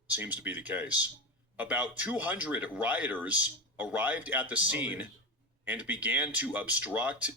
Seems to be the case. About 200 rioters arrived at the scene and began to obstruct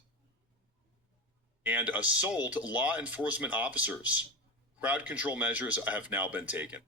and assault law enforcement officers. Crowd control measures have now been taken.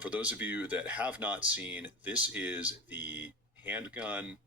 For those of you that have not seen, this is the handgun.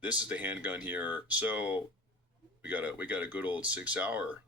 This is the handgun here. So we got a good old 6-hour.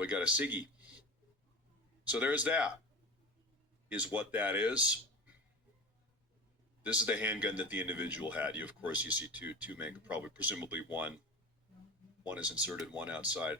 We got a Siggy. So there's that. Is what that is. This is the handgun that the individual had. You, of course, you see two probably presumably one is inserted, one outside.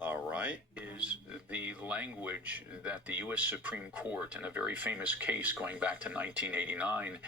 All right. Is the language that the U.S. Supreme Court, in a very famous case going back to 1989,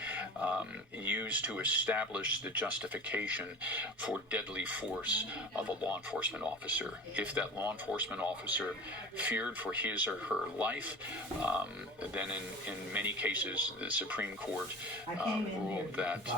used to establish the justification for deadly force of a law enforcement officer. If that law enforcement officer feared for his or her life, then in many cases the Supreme Court ruled that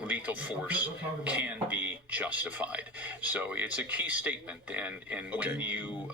lethal force can be justified. So it's a key statement. And when you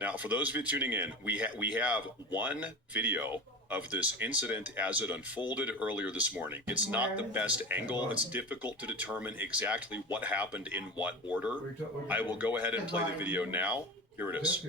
now, for those of you tuning in, we have one video of this incident as it unfolded earlier this morning. It's not the best angle. It's difficult to determine exactly what happened in what order. I will go ahead and play the video now. Here it is.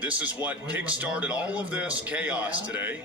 This is what kick-started all of this chaos today.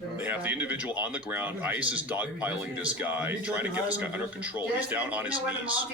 They have the individual on the ground. ICE is dogpiling this guy, trying to get this guy under control. He's down on his knees.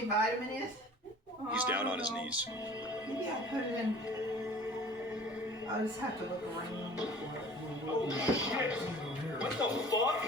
He's down on his knees. Maybe I put it in. I'll just have to look around. Oh shit! What the fuck?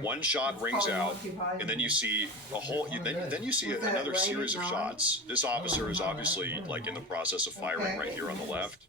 One shot rings out, and then you see a whole. Then you see another series of shots. This officer is obviously like in the process of firing right here on the left.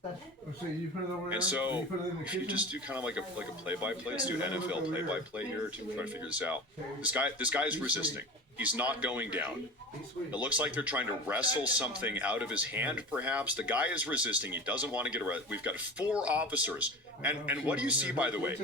And so you just do kind of like a play-by-play. Let's do NFL play-by-play here to try to figure this out. This guy is resisting. He's not going down. It looks like they're trying to wrestle something out of his hand, perhaps. The guy is resisting. He doesn't want to get arrested. We've got 4 officers. And what do you see, by the way?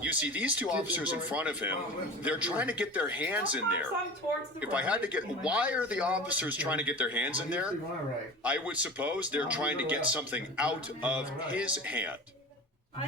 You see these 2 officers in front of him. They're trying to get their hands in there. If I had to get, why are the officers trying to get their hands in there? I would suppose they're trying to get something out of his hand.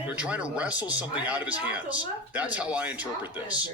They're trying to wrestle something out of his hands. That's how I interpret this.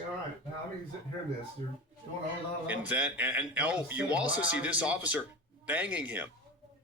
And then, oh, you also see this officer banging him.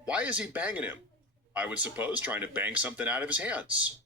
Why is he banging him? I would suppose trying to bang something out of his hands.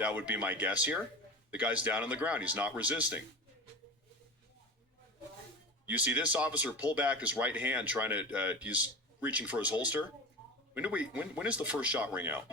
That would be my guess here. The guy's down on the ground. He's not resisting. You see this officer pull back his right hand, trying to, he's reaching for his holster. When does the first shot ring out?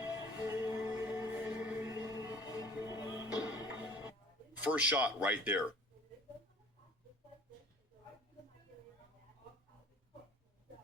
First shot right there.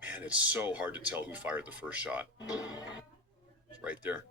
Man, it's so hard to tell who fired the first shot. It's right there.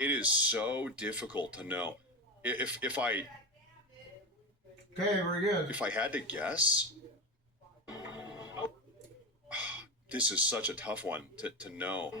It is so difficult to know. If I... Okay, very good. If I had to guess... This is such a tough one to know.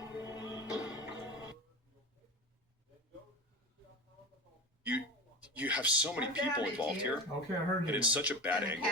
You have so many people involved here, okay, I heard you. and it's such a bad angle.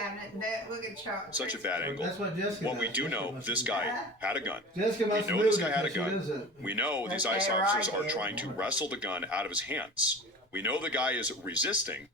Such a bad angle. That's what Jessica What we do know, this guy had a gun. We Jessica must know have this moved guy had a because she gun. does it. We know these ICE officers are trying to wrestle the gun out of his hands. We know the guy is resisting,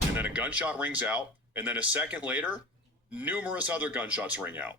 and then a gunshot rings out, and then a second later, numerous other gunshots ring out.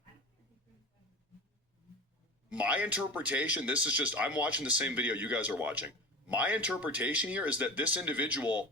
My interpretation, this is just, I'm watching the same video you guys are watching. My interpretation here is that this individual,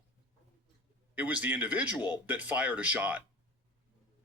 it was the individual that fired a shot.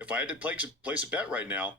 If I had to place a bet right now,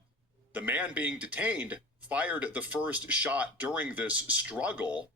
the man being detained fired the first shot during this struggle,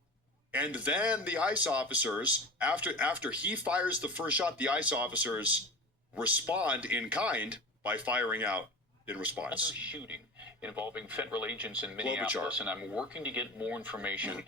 and then the ICE officers, after he fires the first shot, the ICE officers respond in kind by firing out in response. Another shooting involving federal agents in Minneapolis, and I'm working to get more information.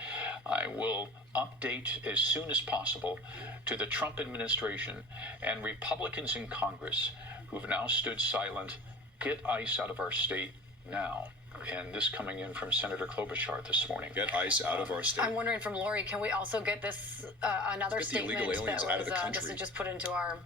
I will update as soon as possible to the Trump administration and Republicans in Congress who've now stood silent. Get ICE out of our state now. And this coming in from Senator Klobuchar this morning. Get ICE out of our state. I'm wondering from Lori, can we also get this another statement that was this is just put into our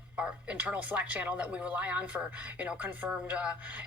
internal Slack channel that we rely on for confirmed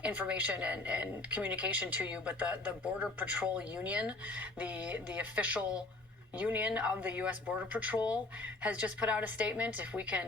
information and communication to you. But the Border Patrol Union, the official union of the U.S. Border Patrol, has just put out a statement. If we can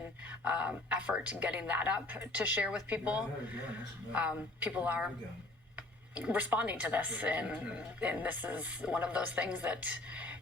effort getting that up to share with people, people are responding to this, and this is one of those things that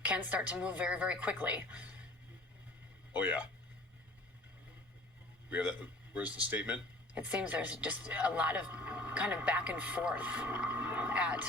can start to move very, very quickly. Oh yeah. We have that. Where's the statement? It seems there's just a lot of kind of back and forth at.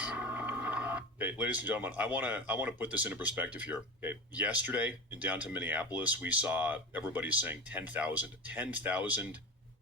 Okay, ladies and gentlemen, I want to put this into perspective here. Okay, yesterday in downtown Minneapolis, we saw everybody saying 10,000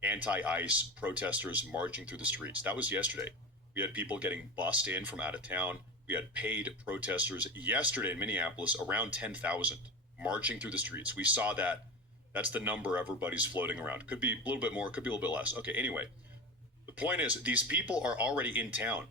anti-ICE protesters marching through the streets. That was yesterday. We had people getting bussed in from out of town. We had paid protesters yesterday in Minneapolis, around 10,000 marching through the streets. We saw that. That's the number everybody's floating around. Could be a little bit more, could be a little bit less. Okay, anyway, the point is these people are already in town.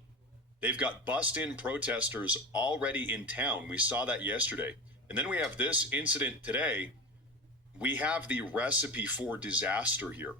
They've got bussed in protesters already in town. We saw that yesterday. And then we have this incident today. We have the recipe for disaster here.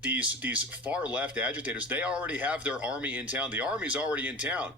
These far left agitators, they already have their army in town. The army's already in town.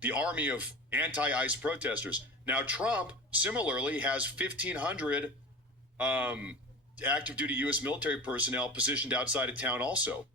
The army of anti-ICE protesters. Now, Trump similarly has 1,500 active duty U.S. military personnel positioned outside of town also.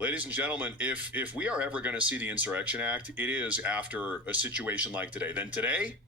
Ladies and gentlemen, if we are ever going to see the Insurrection Act, it is after a situation like today. Then today,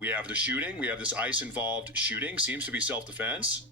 we have the shooting. We have this ICE-involved shooting. Seems to be self-defense.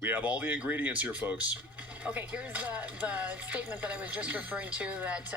We have all the ingredients here, folks. Okay, here's the statement that I was just referring to that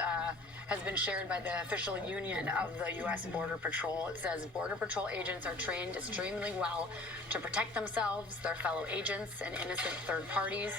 has been shared by the official union of the U.S. Border Patrol. It says, Border Patrol agents are trained extremely well to protect themselves, their fellow agents, and innocent third parties.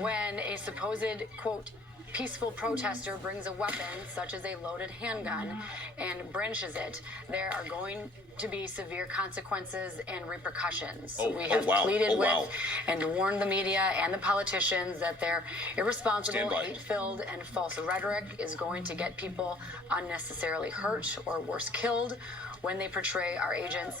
When a supposed, quote, peaceful protester brings a weapon, such as a loaded handgun, and brandishes it, there are going to be severe consequences and repercussions. We have pleaded with and warned the media and the politicians that their irresponsible, hate-filled, and false rhetoric is going to get people unnecessarily hurt or worse, killed when they portray our agents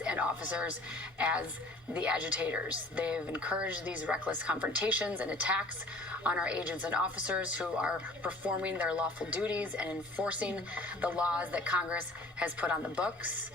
and officers as the agitators. They've encouraged these reckless confrontations and attacks on our agents and officers who are performing their lawful duties and enforcing the laws that Congress has put on the books.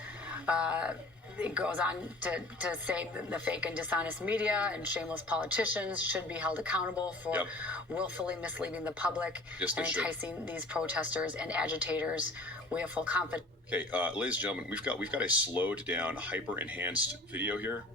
It goes on to say that the fake and dishonest media and shameless politicians should be held accountable for willfully misleading the public and enticing these protesters and agitators. We have full confidence. Okay, ladies and gentlemen, we've got a slowed down, hyper enhanced video here.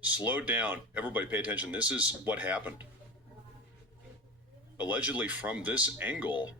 Slowed down. Everybody pay attention. This is what happened. Allegedly from this angle.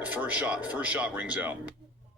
The first shot rings out.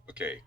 Okay.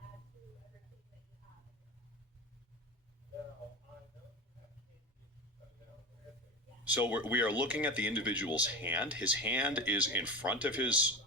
So we are looking at the individual's hand. His hand is in front of his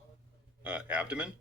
abdomen.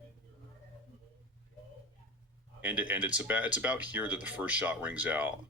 And it's about here that the first shot rings out.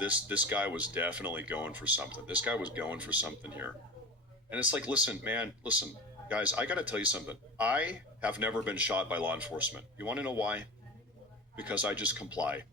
This guy was definitely going for something. This guy was going for something here. And it's like, listen, man, listen, guys, I got to tell you something. I have never been shot by law enforcement. You want to know why? Because I just comply.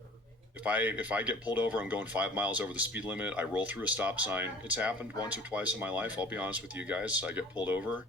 If I get pulled over, I'm going 5 miles over the speed limit. I roll through a stop sign. It's happened once or twice in my life. I'll be honest with you guys. I get pulled over.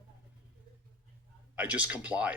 I just comply.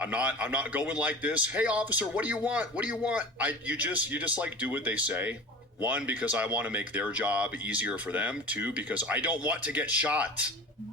I'm not going like this. Hey, officer, what do you want? What do you want? You just like do what they say. 1, because I want to make their job easier for them. 2, because I don't want to get shot.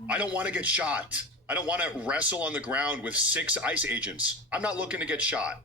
I don't want to get shot. I don't want to wrestle on the ground with 6 ICE agents. I'm not looking to get shot.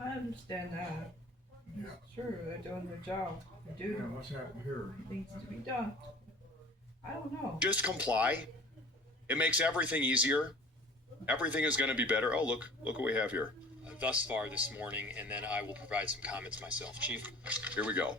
I understand that. Yeah. Sure, they're doing their job. Their duty. Yeah, what's happening here? Needs to be done. I don't know. Just comply. It makes everything easier. Everything is going to be better. Oh, look what we have here. Thus far this morning, and then I will provide some comments myself. Chief. Here we go.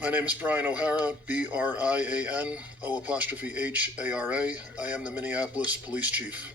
My name is Brian O'Hara, BRIAN, O''HARA. I am the Minneapolis Police Chief.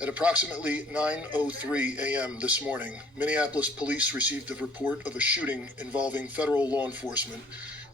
At approximately 9:03 a.m. this morning, Minneapolis police received a report of a shooting involving federal law enforcement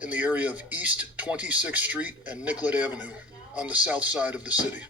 in the area of East 26th Street and Nicollet Avenue on the south side of the city.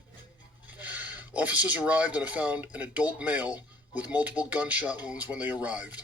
Officers arrived and found an adult male with multiple gunshot wounds when they arrived.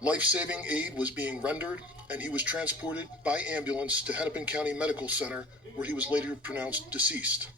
Life-saving aid was being rendered, and he was transported by ambulance to Hennepin County Medical Center, where he was later pronounced deceased.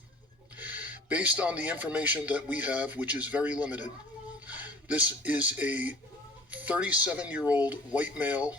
Based on the information that we have, which is very limited, this is a 37-year-old white male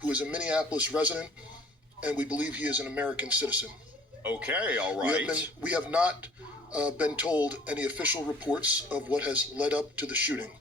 who is a Minneapolis resident, and we believe he is an American citizen. Okay, all right. We have not been told any official reports of what has led up to the shooting,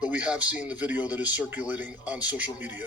but we have seen the video that is circulating on social media.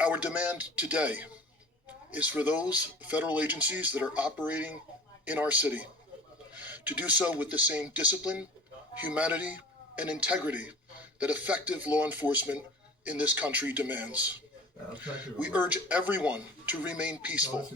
Our demand today is for those federal agencies that are operating in our city to do so with the same discipline, humanity, and integrity that effective law enforcement in this country demands. We urge everyone to remain peaceful.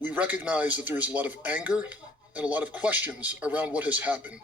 We recognize that there is a lot of anger and a lot of questions around what has happened,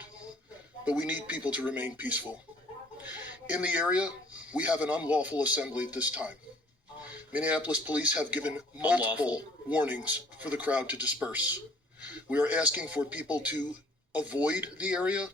but we need people to remain peaceful. In the area, we have an unlawful assembly at this time. Minneapolis police have given multiple warnings for the crowd to disperse. We are asking for people to avoid the area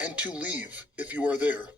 and to leave if you are there.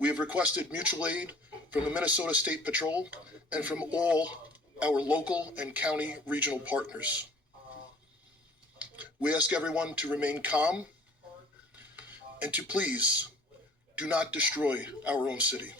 We have requested mutual aid from the Minnesota State Patrol and from all our local and county regional partners. We ask everyone to remain calm and to please do not destroy our own city.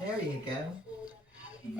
There you go.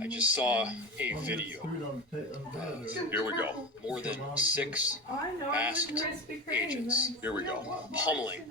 I just saw a video. Here we go. More than 6 masked agents Here we go. pummeling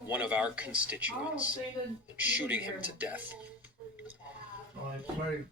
one of our constituents and shooting him to death.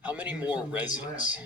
How many more residents,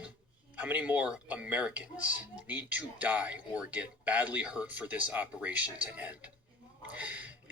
how many more Americans need to die or get badly hurt for this operation to end?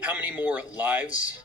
How many more lives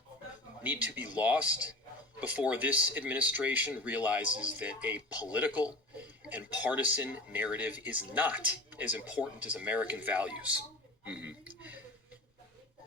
need to be lost before this administration realizes that a political and partisan narrative is not as important as American values?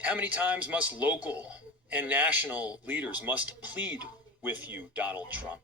How many times must local and national leaders must plead with you, Donald Trump,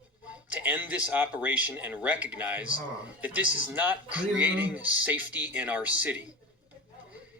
to end this operation and recognize that this is not creating safety in our city?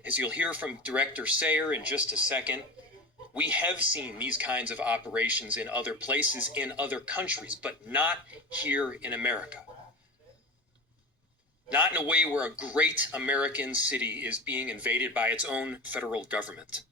As you'll hear from Director Sayer in just a second, we have seen these kinds of operations in other places, in other countries, but not here in America. Not in a way where a great American city is being invaded by its own federal government.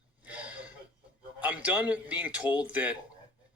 I'm done being told that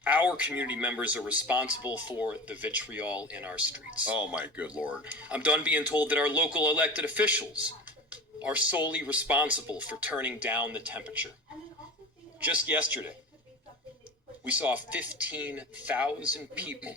our community members are responsible for the vitriol in our streets. Oh my good Lord. I'm done being told that our local elected officials are solely responsible for turning down the temperature. Just yesterday, we saw 15,000 people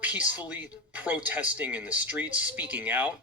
peacefully protesting in the streets, speaking out,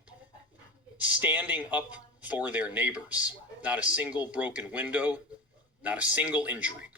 standing up for their neighbors. Not a single broken window, not a single injury.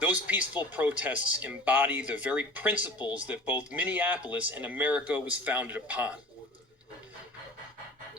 Those peaceful protests embody the very principles that both Minneapolis and America was founded upon.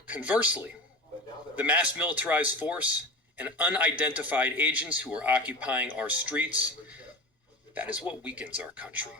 Conversely, the mass militarized force and unidentified agents who are occupying our streets, that is what weakens our country.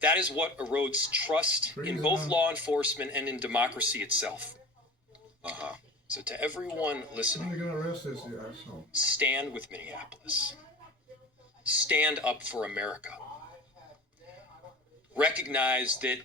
That is what erodes trust in both law enforcement and in democracy itself. So to everyone listening, stand with Minneapolis. Stand up for America. Recognize that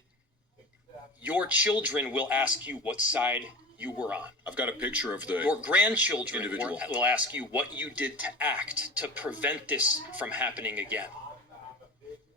your children will ask you what side you were on. I've got a picture of the Your grandchildren individual. will ask you what you did to act to prevent this from happening again.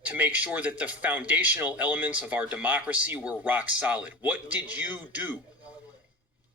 To make sure that the foundational elements of our democracy were rock solid. What did you do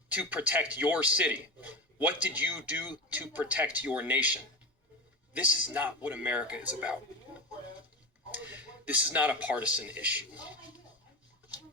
to protect your city? What did you do to protect your nation? This is not what America is about. This is not a partisan issue.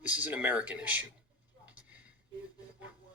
This is an American issue.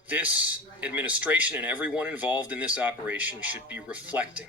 This administration and everyone involved in this operation should be reflecting.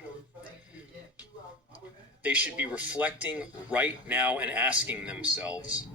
They should be reflecting right now and asking themselves,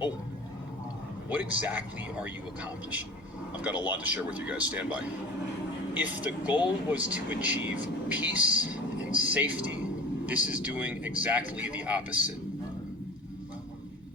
what exactly are you accomplishing? I've got a lot to share with you guys. Stand by. If the goal was to achieve peace and safety, this is doing exactly the opposite.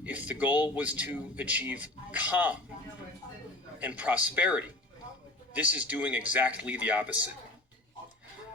If the goal was to achieve calm and prosperity, this is doing exactly the opposite.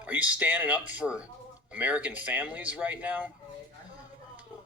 Are you standing up for American families right now?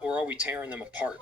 Or are we tearing them apart?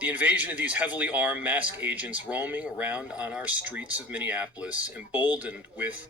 The invasion of these heavily armed masked agents roaming around on our streets of Minneapolis, emboldened with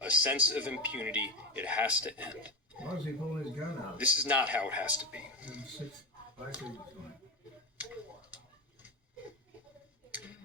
a sense of impunity, it has to end. Why is he pulling his gun out? This is not how it has to be.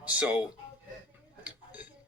So,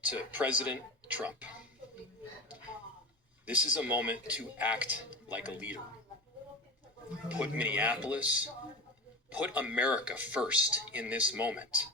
to President Trump, this is a moment to act like a leader. Put Minneapolis, put America first in this moment.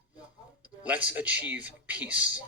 Let's achieve peace.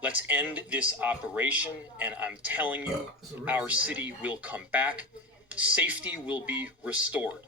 Let's end this operation, and I'm telling you, our city will come back. Safety will be restored.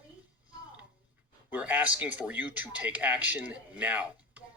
We're asking for you to take action now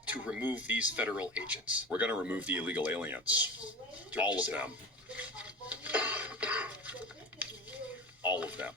to remove these federal agents. We're going to remove the illegal aliens. All of them. All of them.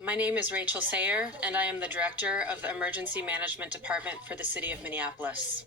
My name is Rachel Sayer, and I am the Director of the Emergency Management Department for the City of Minneapolis.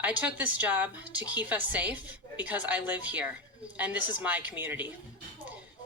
I took this job to keep us safe because I live here, and this is my community.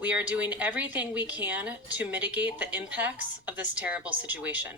We are doing everything we can to mitigate the impacts of the this terrible situation.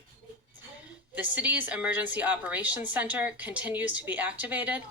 The city's Emergency Operations Center continues to be activated,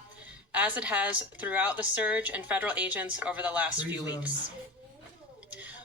as it has throughout the surge in federal agents over the last few weeks.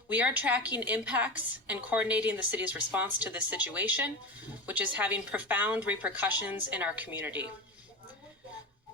We are tracking impacts and coordinating the city's response to this situation, which is having profound repercussions in our community.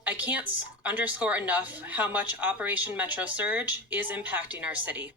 I can't underscore enough how much Operation Metro Surge is impacting our city.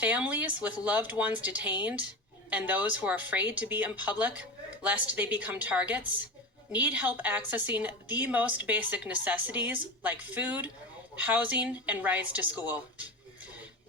Families with loved ones detained and those who are afraid to be in public lest they become targets need help accessing the most basic necessities like food, housing, and rides to school.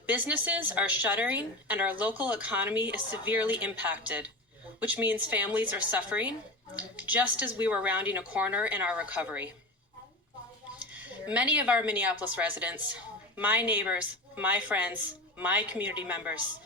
Businesses are shuttering and our local economy is severely impacted, which means families are suffering, just as we were rounding a corner in our recovery. Many of our Minneapolis residents, my neighbors, my friends, my community members,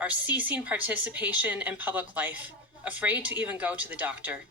are ceasing participation in public life, afraid to even go to the doctor.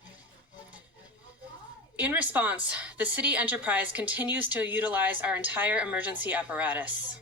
In response, the city enterprise continues to utilize our entire emergency apparatus.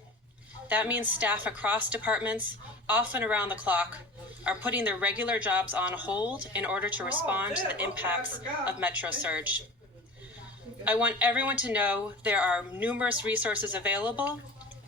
That means staff across departments, often around the clock, are putting their regular jobs on hold in order to respond to the impacts of Metro Surge. I want everyone to know there are numerous resources available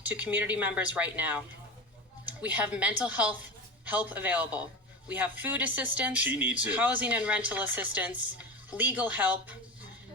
to community members right now. We have mental health help available. We have food assistance, housing and rental assistance, legal help.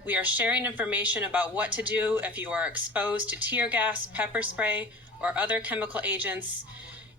We are sharing information about what to do if you are exposed to tear gas, pepper spray, or other chemical agents,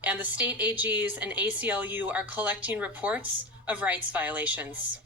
and the state AGs and ACLU are collecting reports of rights violations.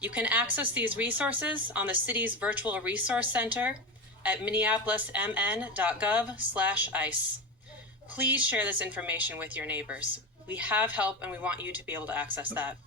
You can access these resources on the city's virtual resource center at minneapolismn.gov/ICE. Please share this information with your neighbors. We have help and we want you to be able to access that.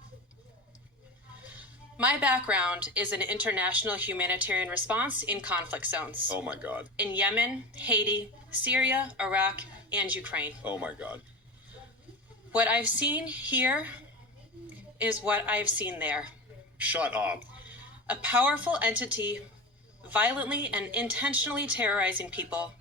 My background is in international humanitarian response in conflict zones. Oh my God. In Yemen, Haiti, Syria, Iraq, and Ukraine. Oh my God. What I've seen here is what I've seen there. Shut up. A powerful entity violently and intentionally terrorizing people,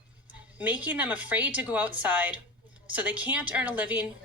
making them afraid to go outside so they can't earn a living,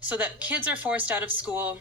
so that kids are forced out of school.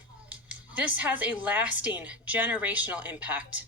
This has a lasting generational impact.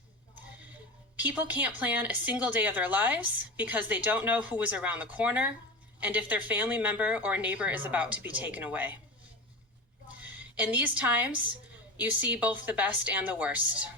People can't plan a single day of their lives because they don't know who is around the corner and if their family member or neighbor is about to be taken away. In these times, you see both the best and the worst.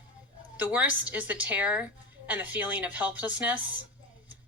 The worst is the terror and the feeling of helplessness.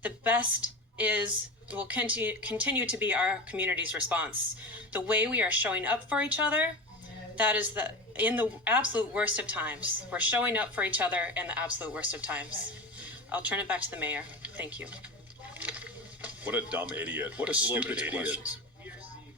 The best will continue to be our community's response. The way we are showing up for each other, that is in the absolute worst of times. We're showing up for each other in the absolute worst of times. I'll turn it back to the mayor. Thank you. What a dumb idiot. What a stupid idiot. We are seeing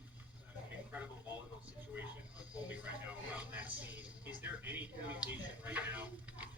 an incredible volatile situation unfolding right now around that scene. Is there any communication right now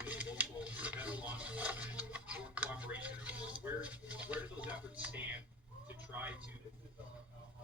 with local federal law enforcement or cooperation, or where do those efforts stand to try to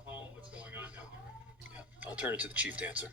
calm what's going on down there right now? Yeah, I'll turn it to the chief to answer.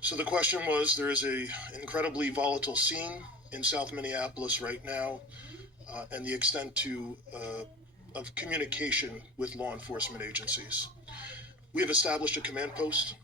So the question was, there is an incredibly volatile scene in South Minneapolis right now, and the extent of communication with law enforcement agencies. We have established a command post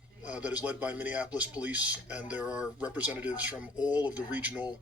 that is led by Minneapolis Police, and there are representatives from all of the regional,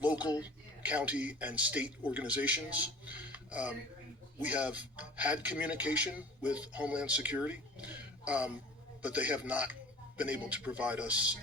local, county, and state organizations. We have had communication with Homeland Security, but they have not been able to provide us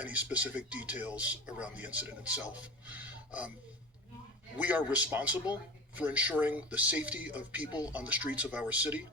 any specific details around the incident itself. We are responsible for ensuring the safety of people on the streets of our city,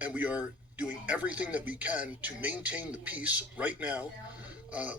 and we are doing everything that we can to maintain the peace right now,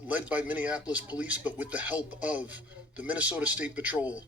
led by Minneapolis Police, but with the help of the Minnesota State Patrol,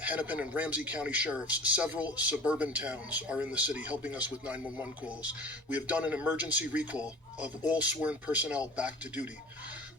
Hennepin and Ramsey County Sheriffs. Several suburban towns are in the city helping us with 911 calls. We have done an emergency recall of all sworn personnel back to duty.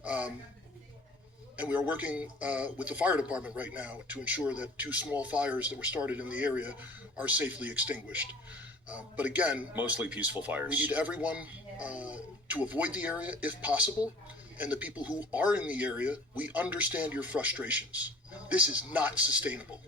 And we are working with the fire department right now to ensure that 2 small fires that were started in the area are safely extinguished. But again, mostly peaceful fires. We need everyone to avoid the area if possible. And the people who are in the area, we understand your frustrations. This is not sustainable.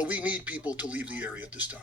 But we need people to leave the area at this time.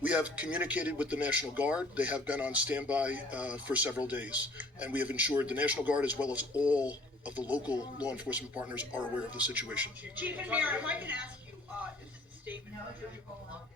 We have communicated with the National Guard. They have been on standby for several days, and we have ensured the National Guard, as well as all of the local law enforcement partners, are aware of the situation. Chief and Mayor, if I can ask you, this is a statement from Patricia Bullock,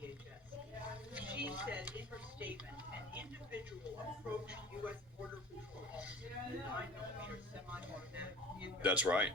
DHS. She said in her statement, an individual approached U.S. Border Patrol officer with a 9mm semi-automatic. That's right.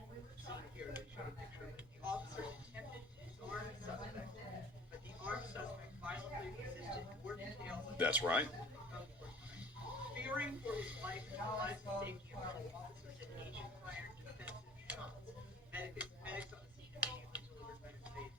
Here, they showed a picture. The officers attempted to disarm the suspect, but the armed suspect violently resisted more details. That's right. Fearing for his life and the lives and safety of fellow officers, an agent fired defensive shots. Medics on the scene immediately delivered medical aid.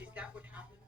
Is that what happened?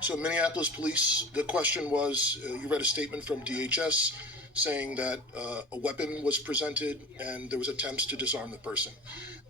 So Minneapolis police, the question was, you read a statement from DHS saying that a weapon was presented and there was attempts to disarm the person.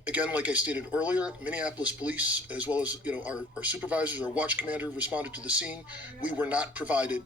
Again, like I stated earlier, Minneapolis police, as well as our supervisors, our watch commander, responded to the scene. We were not provided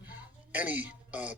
any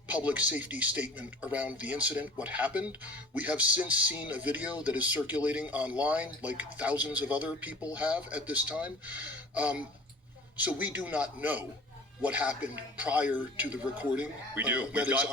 public safety statement around the incident, what happened. We have since seen a video that is circulating online, like thousands of other people have at this time. So we do not know what happened prior to the recording. We do.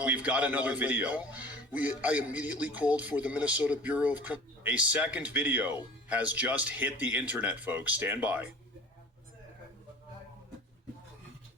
We've got another video. Right, I immediately called for the Minnesota Bureau of Criminal. A second video has just hit the internet, folks. Stand by.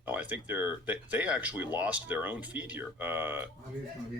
Oh, I think they actually lost their own feed here.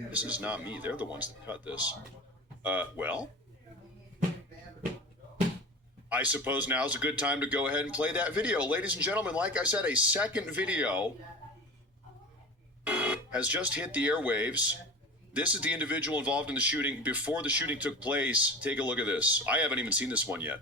This is not me. They're the ones that cut this. Well, I suppose now's a good time to go ahead and play that video. Ladies and gentlemen, like I said, a second video has just hit the airwaves. This is the individual involved in the shooting before the shooting took place. Take a look at this. I haven't even seen this one yet.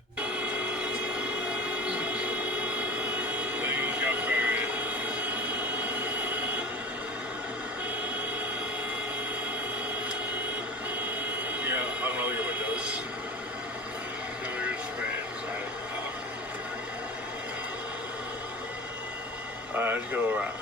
Let's go around.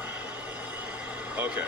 Okay.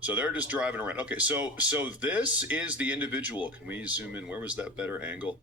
So they're just driving around. Okay, so this is the individual. Can we zoom in? Where was that better angle?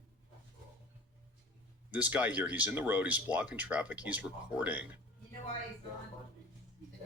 This guy here, he's in the road, he's blocking traffic, he's recording.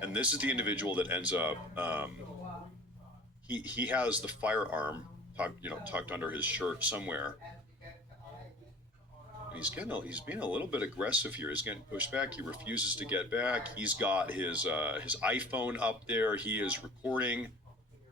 And this is the individual that ends up, he has the firearm tucked under his shirt somewhere. And he's being a little bit aggressive here. He's getting pushed back. He refuses to get back. He's got his iPhone up there. He is recording.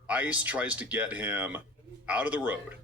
ICE tries to get him out of the road,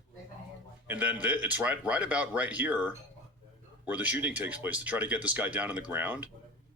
and then it's right about right here where the shooting takes place to try to get this guy down on the ground.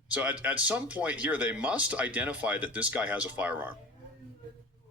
So at some point here, they must identify that this guy has a firearm.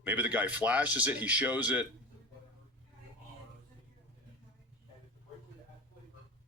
Maybe the guy flashes it. He shows it.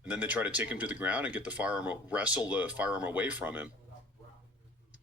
And then they try to take him to the ground and get the firearm, wrestle the firearm away from him.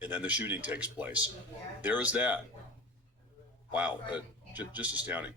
And then the shooting takes place. There's that. Wow, just astounding.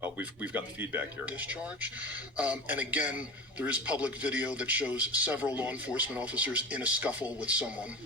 Oh, we've got the feedback here. Discharge. And again, there is public video that shows several law enforcement officers in a scuffle with someone.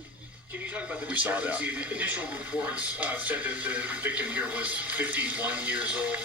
Can you talk about the We saw that. The initial reports said that the victim here was 51 years old.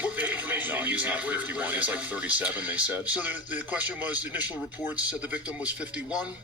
What the information No, that he's you not have, 51. He's like 37, they said. So the question was, the initial reports said the victim was 51.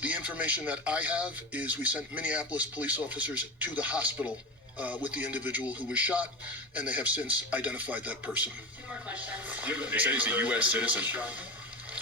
The information that I have is we sent Minneapolis police officers to the hospital with the individual who was shot, and they have since identified that person. Two more questions. They said he's a U.S. citizen.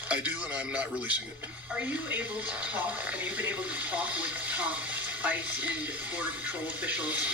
I do, and I'm not releasing it. Are you able to talk, have you been able to talk with top ICE and Border Patrol officials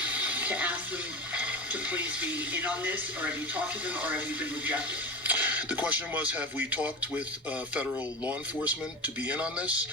to ask them to please be in on this, or have you talked to them, or have you been rejected? The question was, have we talked with federal law enforcement to be in on this?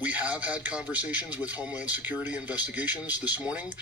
We have had conversations with Homeland Security Investigations this morning.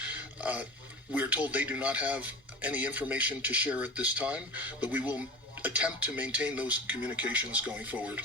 We are told they do not have any information to share at this time, but we will attempt to maintain those communications going forward.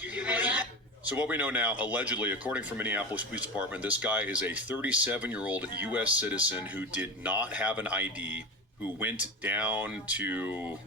So what we know now, allegedly, according to Minneapolis Police Department, this guy is a 37-year-old U.S. citizen who did not have an ID, who went down to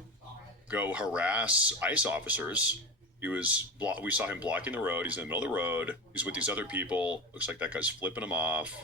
go harass ICE officers. We saw him blocking the road. He's in the middle of the road. He's with these other people. Looks like that guy's flipping him off.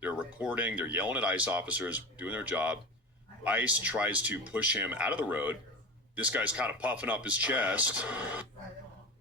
They're recording. They're yelling at ICE officers, doing their job. ICE tries to push him out of the road. This guy's kind of puffing up his chest.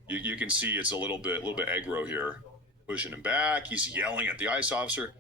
You can see it's a little bit aggro here, pushing him back. He's yelling at the ICE officer,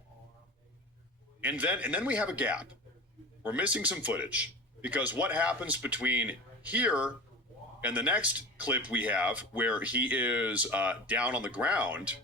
and then we have a gap. We're missing some footage because what happens between here and the next clip we have, where he is down on the ground.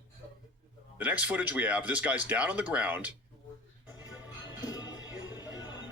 The next footage we have, this guy's down on the ground.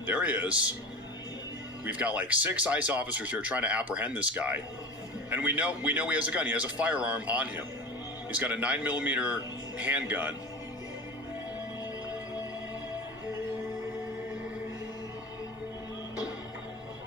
There he is. We've got like 6 ICE officers here trying to apprehend this guy. And we know he has a gun. He has a firearm on him. He's got a 9mm handgun.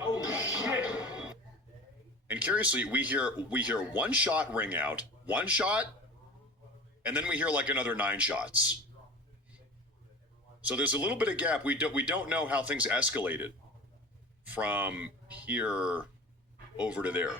Oh shit! And curiously, we hear one shot ring out, one shot, and then we hear like another 9 shots. So there's a little bit of gap. We don't know how things escalated from here over to there.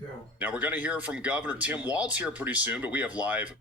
Yeah. Now we're going to hear from Governor Tim Walz here pretty soon, but we have live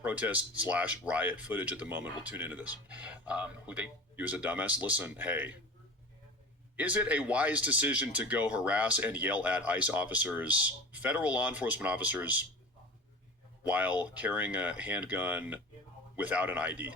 protest/riot footage at the moment. We'll tune into this. He was a dumbass. Listen, hey, is it a wise decision to go harass and yell at ICE officers, federal law enforcement officers, while carrying a handgun without an ID?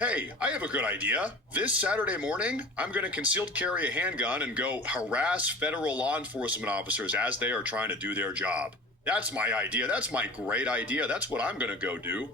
Hey, I have a good idea. This Saturday morning, I'm going to concealed carry a handgun and go harass federal law enforcement officers as they are trying to do their job. That's my idea. That's my great idea. That's what I'm going to go do.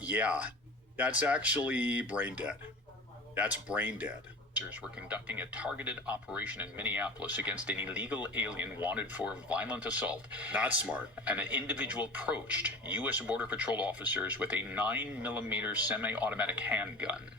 Yeah, that's actually brain dead. That's brain dead. We're conducting a targeted operation in Minneapolis against an illegal alien wanted for violent assault. Not smart. And an individual approached U.S. Border Patrol officers with a 9mm semi-automatic handgun.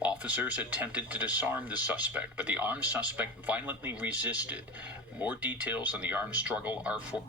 Officers attempted to disarm the suspect, but the armed suspect violently resisted. More details on the armed struggle are for...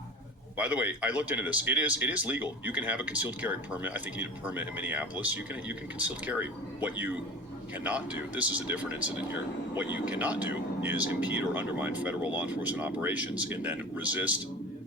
By the way, I looked into this. It is legal. You can have a concealed carry permit. I think you need a permit in Minneapolis. You can concealed carry. What you cannot do, this is a different incident here, what you cannot do is impede or undermine federal law enforcement operations and then resist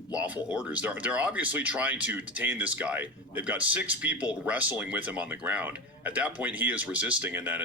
lawful orders. They're obviously trying to detain this guy. They've got 6 people wrestling with him on the ground. At that point, he is resisting, and then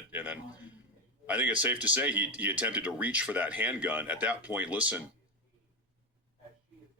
I think it's safe to say he attempted to reach for that handgun. At that point, listen,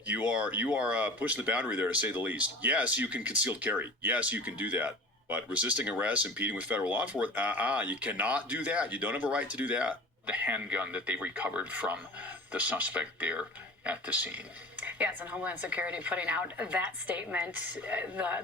you are pushing the boundary there, to say the least. Yes, you can concealed carry. Yes, you can do that. But resisting arrest, impeding with federal law enforcement, you cannot do that. You don't have a right to do that. The handgun that they recovered from the suspect there at the scene. Yes, and Homeland Security putting out that statement,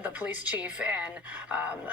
the police chief and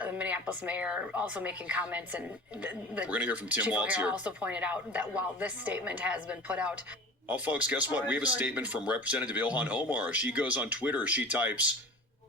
the Minneapolis mayor also making comments, and we're going to hear from Tim Walz here. Also pointed out that while this statement has been put out. Oh, folks, guess what? We have a statement from Representative Ilhan Omar. She goes on Twitter. She types,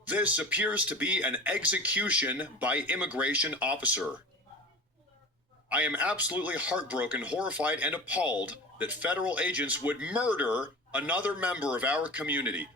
"This appears to be an execution by immigration officer. I am absolutely heartbroken, horrified, and appalled that federal agents would murder another member of our community."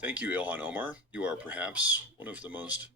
Thank you, Ilhan Omar. You are perhaps one of the most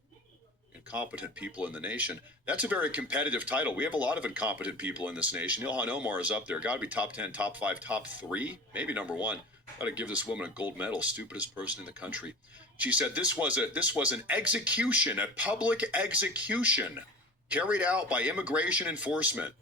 incompetent people in the nation. That's a very competitive title. We have a lot of incompetent people in this nation. Ilhan Omar is up there. Got to be top 10, top 5, top 3, maybe number 1. Got to give this woman a gold medal. Stupidest person in the country. She said this was an execution, a public execution carried out by immigration enforcement.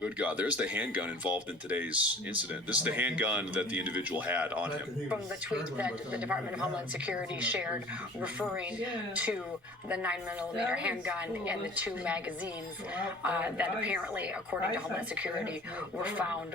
Good God, there's the handgun involved in today's incident. This is the handgun that the individual had on him. From the tweet that the Department of Homeland Security shared, referring to the 9mm handgun and the 2 magazines that apparently, according to Homeland Security, were found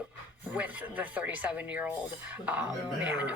with the 37-year-old man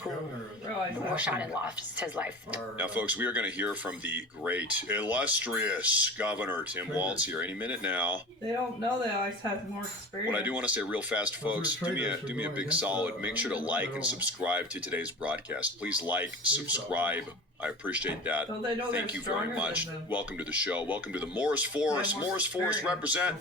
who was shot and lost his life. Now, folks, we are going to hear from the great, illustrious Governor Tim Walz here any minute now. They don't know that ICE has more experience. What I do want to say real fast, folks, do me a big solid. Make sure to like and subscribe to today's broadcast. Please like, subscribe. I appreciate that. Thank you very much. Welcome to the show. Welcome to the Morris Forest. Morris Forest represent.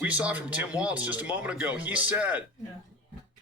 We saw from Tim Walz just a moment ago. He said,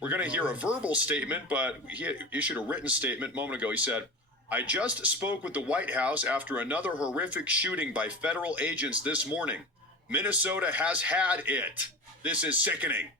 we're going to hear a verbal statement, but he issued a written statement a moment ago. He said, "I just spoke with the White House after another horrific shooting by federal agents this morning. Minnesota has had it. This is sickening.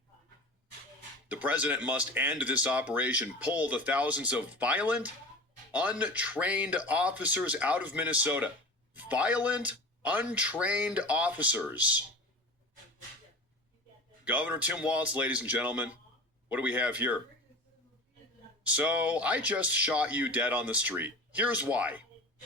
The president must end this operation, pull the thousands of violent, untrained officers out of Minnesota." Violent, untrained officers. Governor Tim Walz, ladies and gentlemen. What do we have here? So I just shot you dead on the street. Here's why.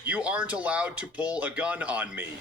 You aren't allowed to pull a gun on me.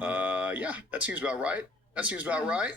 Yeah, that seems about right. That seems about right.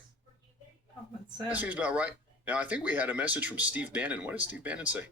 That seems about right. Now, I think we had a message from Steve Bannon. What did Steve Bannon say?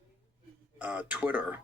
Twitter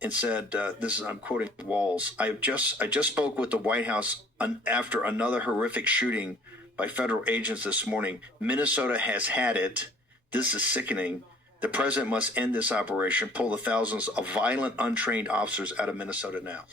and said, I'm quoting Walz, I just spoke with the White House after another horrific shooting by federal agents this morning. Minnesota has had it. This is sickening. The president must end this operation, pull the thousands of violent, untrained officers out of Minnesota now.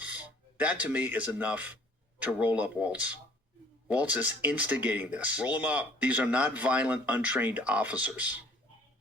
That, to me, is enough to roll up Walz. Walz is instigating this. Roll him up. These are not violent, untrained officers.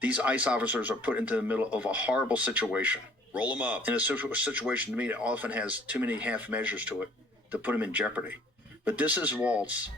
These ICE officers are put into the middle of a horrible situation. Roll them up. And a situation, to me, that often has too many half measures to it to put them in jeopardy. But this is Walz,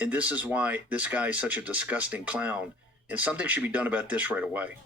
and this is why this guy is such a disgusting clown, and something should be done about this right away.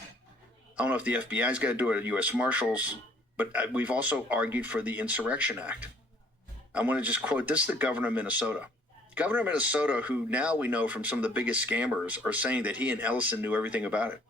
I don't know if the FBI's got to do it, or U.S. Marshals, but we've also argued for the Insurrection Act. I want to just quote, this is the governor of Minnesota. Governor of Minnesota, who now we know from some of the biggest scammers, are saying that he and Ellison knew everything about it.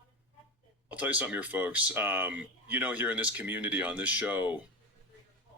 I'll tell you something here, folks. Here in this community on this show,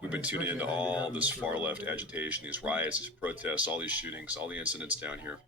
we've been tuning into all this far-left agitation, these riots, these protests, all these shootings, all the incidents down here.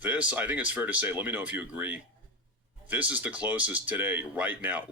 This, I think it's fair to say, let me know if you agree, this is the closest today, right now,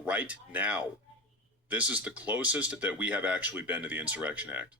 this is the closest that we have actually been to the Insurrection Act.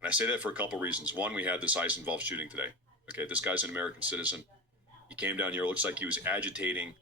And I say that for a couple reasons. One, we had this ICE-involved shooting today. Okay, this guy's an American citizen. He came down here, looks like he was agitating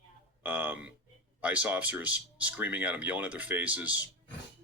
ICE officers, screaming at him, yelling at their faces,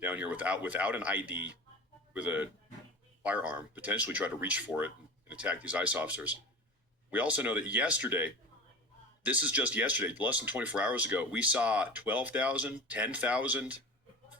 down here without an ID, with a firearm, potentially tried to reach for it and attack these ICE officers. We also know that yesterday, this is just yesterday, less than 24 hours ago, we saw 12,000, 10,000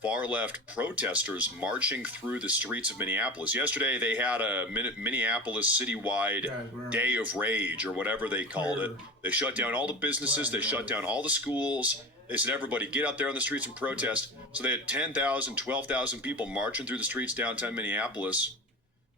far-left protesters marching through the streets of Minneapolis. Yesterday, they had a Minneapolis citywide day of rage, or whatever they called it. They shut down all the businesses. They shut down all the schools. They said, everybody, get out there on the streets and protest. So they had 10,000, 12,000 people marching through the streets downtown Minneapolis.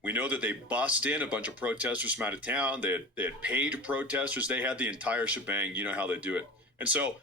We know that they bussed in a bunch of protesters from out of town. They had paid protesters. They had the entire shebang. You know how they do it. And so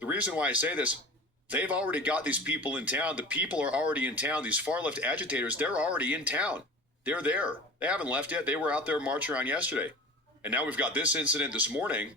the reason why I say this, they've already got these people in town. The people are already in town. These far-left agitators, they're already in town. They're there. They haven't left yet. They were out there marching around yesterday. And now we've got this incident this morning.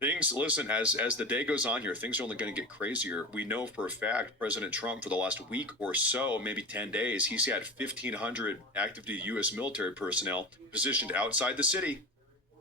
Things, listen, as the day goes on here, things are only going to get crazier. We know for a fact President Trump, for the last week or so, maybe 10 days, he's had 1,500 active duty U.S. military personnel positioned outside the city,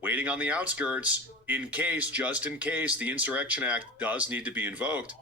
waiting on the outskirts, just in case the Insurrection Act does need to be invoked.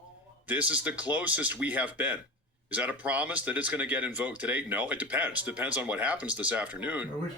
This is the closest we have been. Is that a promise that it's going to get invoked today? No, it depends. Depends on what happens this afternoon.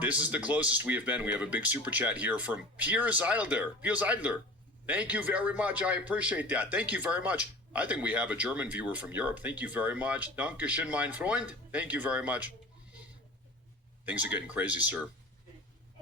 This is the closest we have been. We have a big super chat here from Pierre Zeidler. Pierre Zeidler, thank you very much. I appreciate that. Thank you very much. I think we have a German viewer from Europe. Thank you very much. Danke schön, mein Freund. Thank you very much. Things are getting crazy, sir.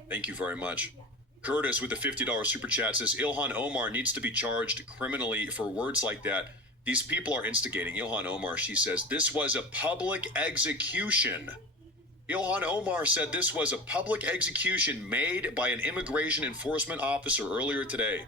Thank you very much. Curtis with the $50 super chat says, Ilhan Omar needs to be charged criminally for words like that. These people are instigating. Ilhan Omar, she says, this was a public execution. Ilhan Omar said this was a public execution made by an immigration enforcement officer earlier today.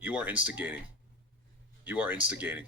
You are instigating. You are instigating.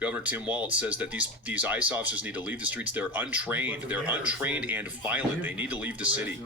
Governor Tim Walz says that these ICE officers need to leave the streets. They're untrained. They're untrained and violent. They need to leave the city.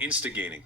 Instigating.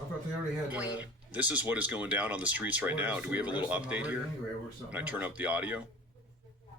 I thought they already had. This is what is going down on the streets right now. Do we have a little update here? Can I turn up the audio?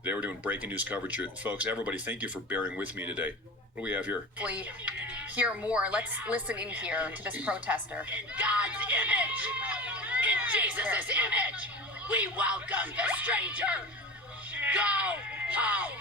Today we're doing breaking news coverage here. Folks, everybody, thank you for bearing with me today. What do we have here? We hear more. Let's listen in here to this protester. In God's image, in Jesus' image, we welcome the stranger. Go home.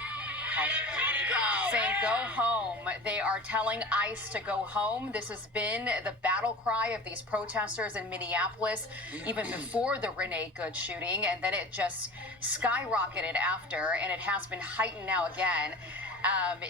Go. Saying go home. They are telling ICE to go home. This has been the battle cry of these protesters in Minneapolis even before the Renee Good shooting, and then it just skyrocketed after, and it has been heightened now again.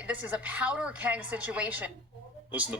This is a powder keg situation. Listen, the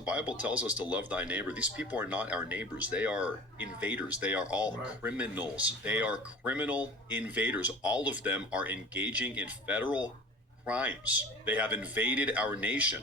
Bible tells us to love thy neighbor. These people are not our neighbors. They are invaders. They are all criminals. They are criminal invaders. All of them are engaging in federal crimes. They have invaded our nation.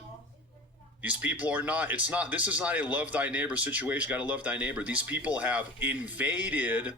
These people are not, this is not a love thy neighbor situation. Got to love thy neighbor. These people have invaded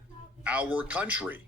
our country.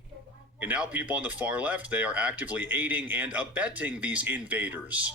And now people on the far left, they are actively aiding and abetting these invaders.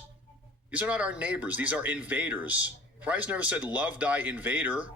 These are not our neighbors. These are invaders. Christ never said love thy invader.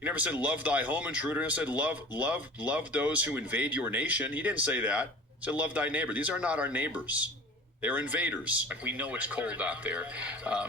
He never said love thy home intruder. He never said love those who invade your nation. He didn't say that. He said love thy neighbor. These are not our neighbors. They're invaders. We know it's cold out there.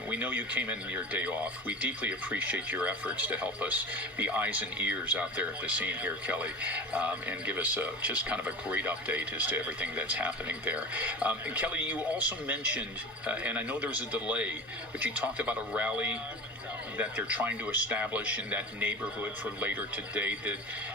We know you came in your day off. We deeply appreciate your efforts to help us be eyes and ears out there at the scene here, Kelly, and give us just kind of a great update as to everything that's happening there. And Kelly, you also mentioned, and I know there's a delay, but you talked about a rally that they're trying to establish in that neighborhood for later today.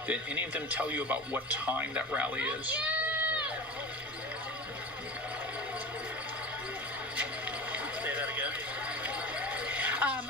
Did any of them tell you about what time that rally is?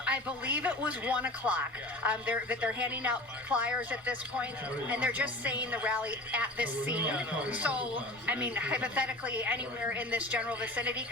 I believe it was 1 o'clock. They're handing out flyers at this point, and they're just saying the rally at this scene. So, I mean, hypothetically, anywhere in this general vicinity.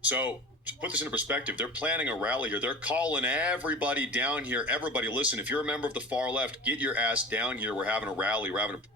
So, to put this into perspective, they're planning a rally here. They're calling everybody down here. Everybody, listen, if you're a member of the far left, get your ass down here. We're having a rally.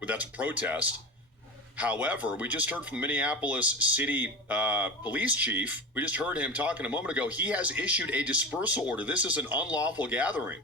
That's a protest. However, we just heard from Minneapolis City Police Chief. We just heard him talking a moment ago. He has issued a dispersal order. This is an unlawful gathering.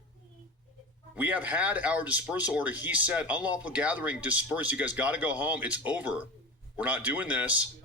We have had our dispersal order. He said, unlawful gathering, disperse. You guys got to go home. It's over. We're not doing this.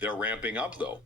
They're ramping up, though.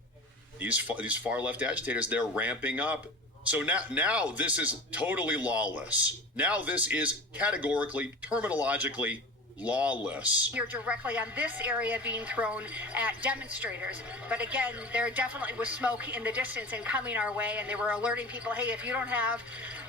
These far left agitators, they're ramping up. So now this is totally lawless. Now this is categorically, terminologically lawless. You're directly on this area being thrown at demonstrators. But again, there definitely was smoke in the distance and coming our way, and they were alerting people, hey, if you don't have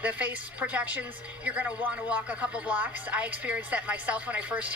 the face protections, you're going to want to walk a couple blocks. I experienced that myself when I first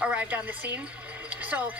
arrived on the scene. So,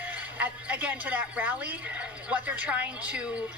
again, to that rally, what they're trying to,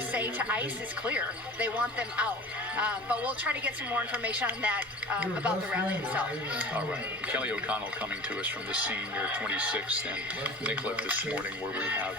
say to ICE is clear. They want them out. But we'll try to get some more information on that about the rally itself. All right. Kelly O'Connell coming to us from the scene near 26th and Nicollet this morning, where we have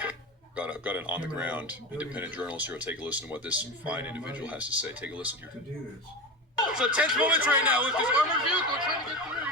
got an on-the-ground independent journalist here. We'll take a listen to what this fine individual has to say. Take a listen here. So tense moments right now with this armored vehicle trying to get through here.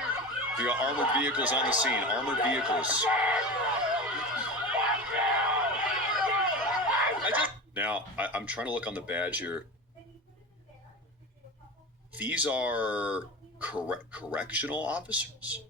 We got armored vehicles on the scene. Armored vehicles. Now, I'm trying to look on the badge here. These are correctional officers?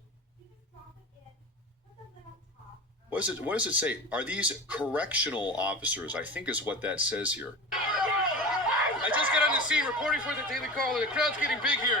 What does it say? Are these correctional officers? I think is what that says here. I just got on the scene reporting for the Daily Caller. The crowd's getting big here.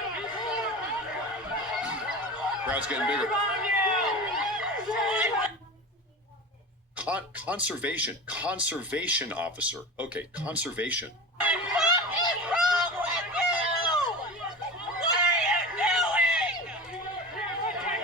Crowd's getting bigger. Conservation officer. Okay, conservation. What is wrong with you? What are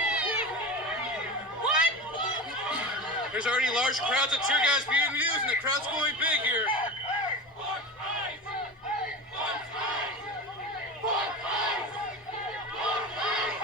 you doing? What? There's already large crowds of tear gas being used, and the crowd's going big here.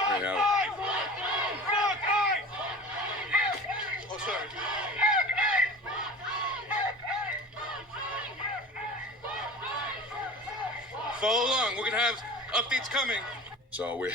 There you have it. Oh, sorry. Follow along. We're gonna have updates coming. So we're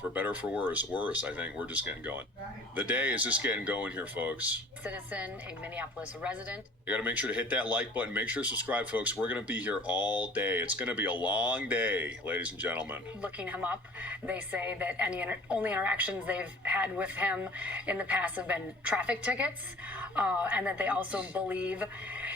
for better or for worse, I think we're just getting going. The day is just getting going here, folks. Citizen, a Minneapolis resident. You got to make sure to hit that like button. Make sure to subscribe, folks. We're going to be here all day. It's going to be a long day, ladies and gentlemen. Looking him up, they say that only interactions they've had with him in the past have been traffic tickets, and that they also believe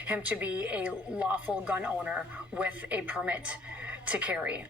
him to be a lawful gun owner with a permit to carry.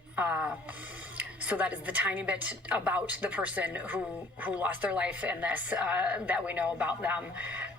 So that is the tiny bit about the person who lost their life in this that we know about them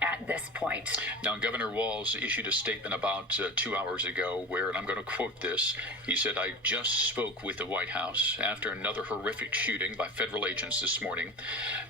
at this point. Now, Governor Walz issued a statement about 2 hours ago where, and I'm going to quote this, he said, "I just spoke with the White House after another horrific shooting by federal agents this morning.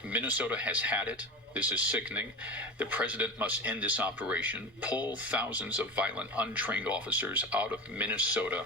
Minnesota has had it. This is sickening. The president must end this operation, pull thousands of violent, untrained officers out of Minnesota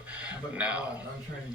now,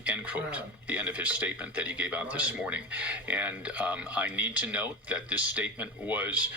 end quote. The end of his statement that he gave out this morning. And I need to note that this statement was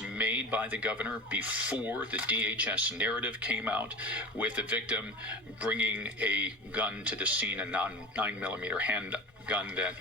made by the governor before the DHS narrative came out, with the victim bringing a gun to the scene, a 9mm handgun that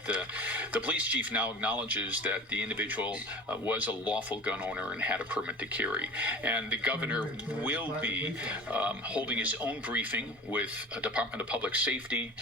the police chief now acknowledges that the individual was a lawful gun owner and had a permit to carry. And the governor will be holding his own briefing with Department of Public Safety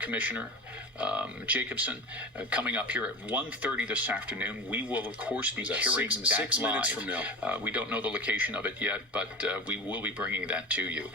Commissioner Jacobson coming up here at 1:30 this afternoon. We will, of course, be carrying that 6 live. minutes from now. We don't know the location of it yet, but we will be bringing that to you.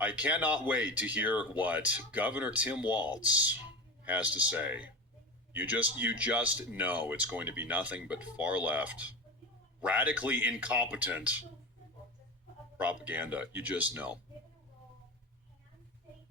I cannot wait to hear what Governor Tim Walz has to say. You just know it's going to be nothing but far left, radically incompetent propaganda. You just know.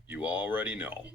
You already know.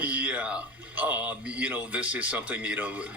Yeah. This is something,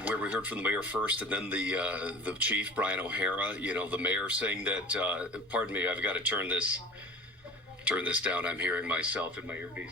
where we heard from the mayor first and then the chief, Brian O'Hara, the mayor saying that, pardon me, I've got to turn this down. I'm hearing myself in my earpiece.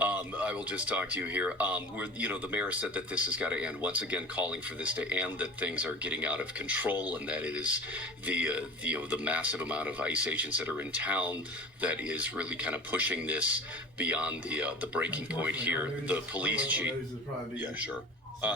I will just talk to you here. The mayor said that this has got to end. Once again, calling for this to end, that things are getting out of control, and that it is the massive amount of ICE agents that are in town that is really kind of pushing this beyond the breaking point here. The police chief. Yeah, sure.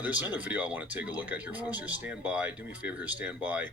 There's another video I want to take a look at here, folks. Here, stand by. Do me a favor here. Stand by.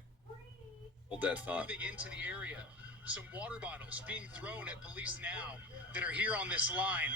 Hold that thought. Moving into the area, some water bottles being thrown at police now that are here on this line.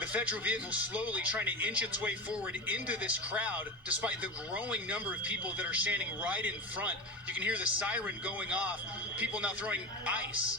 The federal vehicle slowly trying to inch its way forward into this crowd, despite the growing number of people that are standing right in front. You can hear the siren going off. People now throwing ice.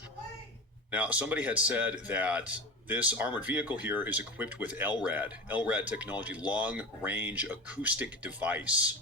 Now, somebody had said that this armored vehicle here is equipped with LRAD technology, long-range acoustic device,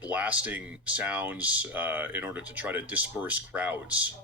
blasting sounds in order to try to disperse crowds.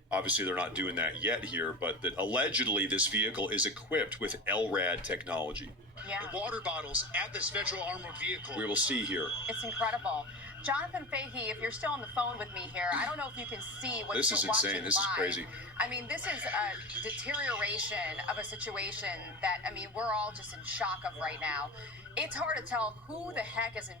Obviously, they're not doing that yet here, but that allegedly this vehicle is equipped with LRAD technology. Yeah. The water bottles at this federal armored vehicle. We will see here. It's incredible. Jonathan Fahey, if you're still on the phone with me here, I don't know if you can see what this is insane. This is crazy. I mean, this is a deterioration of a situation that, we're all just in shock of right now. It's hard to tell who the heck is in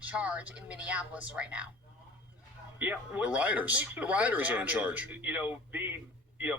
charge in Minneapolis right now. Yeah, the riders are in charge.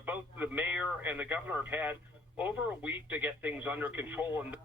Both the mayor and the governor have had over a week to get things under control. And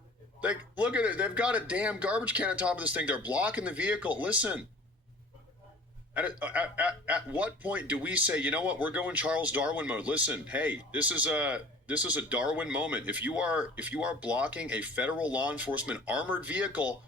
look at it. They've got a damn garbage can on top of this thing. They're blocking the vehicle. Listen. At what point do we say, you know what, we're going Charles Darwin mode? Listen, hey, this is a Darwin moment. If you are blocking a federal law enforcement armored vehicle,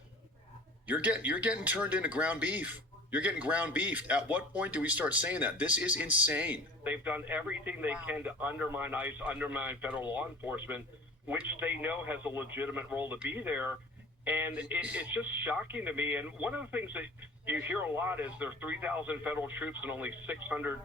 you're getting turned into ground beef. You're getting ground beefed. At what point do we start saying that? This is insane. They've done everything they can to undermine ICE, undermine federal law enforcement, which they know has a legitimate role to be there. And it's just shocking to me. And one of the things that you hear a lot is there are 3,000 federal troops and only 600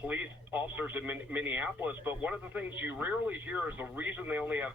police officers in Minneapolis. But one of the things you rarely hear is the reason they only have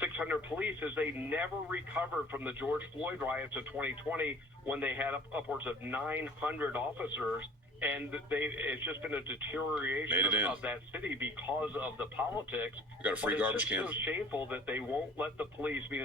600 police is they never recovered from the George Floyd riots of 2020 when they had upwards of 900 officers. And it's just been a deterioration of that city because of the politics. We got a free garbage can. It's so shameful that they won't let the police be.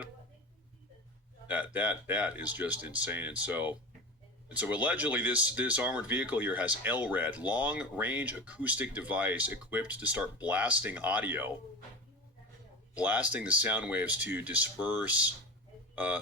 That is just insane. And so allegedly this armored vehicle here has LRAD, long range acoustic device, equipped to start blasting audio, blasting the sound waves to disperse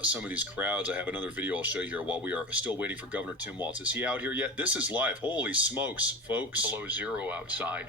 some of these crowds. I have another video I'll show you here while we are still waiting for Governor Tim Walz. Is he out here yet? This is live. Holy smokes, folks. Below zero outside.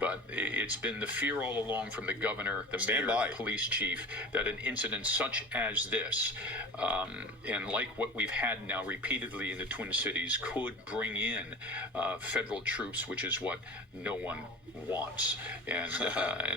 But it's been the fear all along from the governor, the mayor, the police chief, that an incident such as this, and like what we've had now repeatedly in the Twin Cities, could bring in federal troops, which is what no one wants. And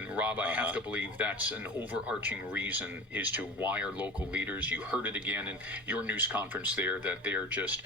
Rob, I have to believe that's an overarching reason as to why our local leaders, you heard it again in your news conference there, that they're just,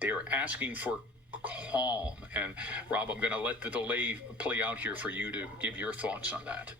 they're asking for calm. And Rob, I'm going to let the delay play out here for you to give your thoughts on that.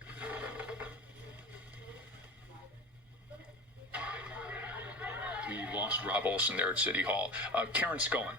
lost Rob Olson there at City Hall. Karen Scullen,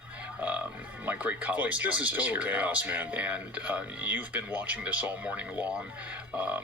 my great colleague, Folks, this is total chaos, man. And you've been watching this all morning long. I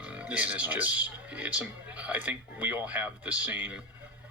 think we all have the same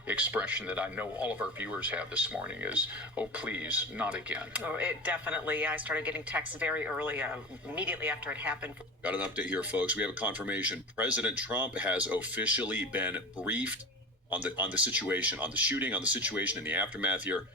expression that I know all of our viewers have this morning is, oh, please, not again. Oh, it definitely. I started getting texts very early, immediately after it happened. Got an update here, folks. We have a confirmation. President Trump has officially been briefed on the situation, on the shooting, on the situation in the aftermath here.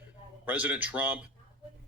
President Trump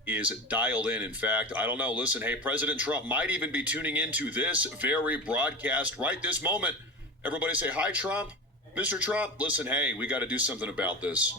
is dialed in. In fact, I don't know. Listen, hey, President Trump might even be tuning into this very broadcast right this moment. Everybody say, hi, Trump. Mr. Trump, listen, hey, we got to do something about this.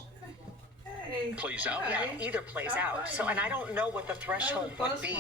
Plays out. Yeah, either plays out. So, and I don't know what the threshold would be.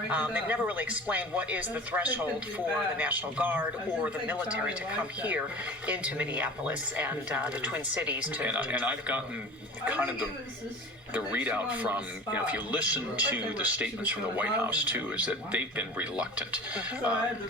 They've never really explained what is the threshold for the National Guard or the military to come here into Minneapolis and the Twin Cities. And I've gotten kind of the readout from, if you listen to the statements from the White House, too, is that they've been reluctant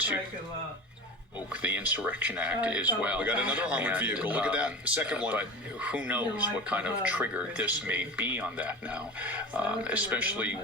to the Insurrection Act as well. We got another armored vehicle. Look at that. The second one. But who knows what kind of trigger this may be on that now, especially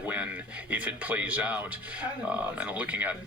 if it plays out, and I'm looking at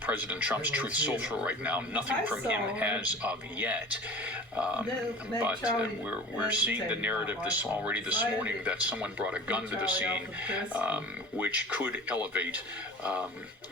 President Trump's Truth Social right now, nothing from him as of yet. But we're seeing the narrative this morning that someone brought a gun to the scene, which could elevate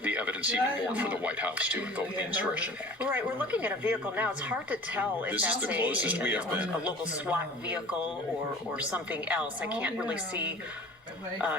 the evidence even more for the White House to invoke the Insurrection Act. Right, we're looking at a vehicle now. It's hard to tell if that's a local SWAT vehicle or something else. I can't really see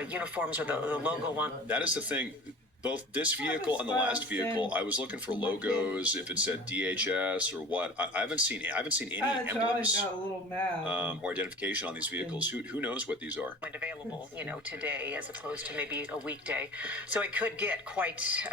uniforms or the logo on. That is the thing. Both this vehicle and the last vehicle, I was looking for logos, if it said DHS or what. I haven't seen any emblems or identification on these vehicles. Who knows what these are? Available, today as opposed to maybe a weekday. So it could get quite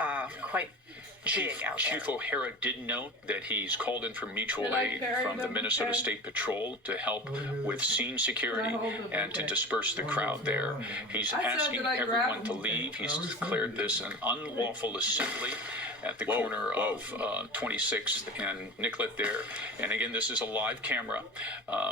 big out there. Chief O'Hara did note that he's called in for mutual aid from the Minnesota State Patrol to help with scene security and to disperse the crowd there. He's asking everyone to leave. He's declared this an unlawful assembly at the corner of 26th and Nicollet there. And again, this is a live camera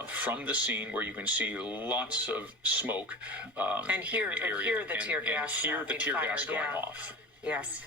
from the scene where you can see lots of smoke. And hear the tear gas. And hear the tear gas going off. Yes.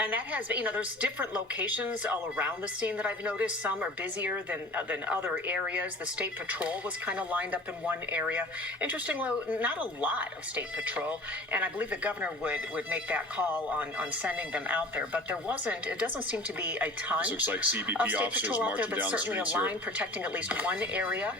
And that has, there's different locations all around the scene that I've noticed. Some are busier than other areas. The State Patrol was kind of lined up in one area. Interestingly, not a lot of State Patrol, and I believe the governor would make that call on sending them out there. But it doesn't seem to be a ton. This looks like CBP of State officers Patrol out there, marching but down the certainly streets a line here. protecting at least one area.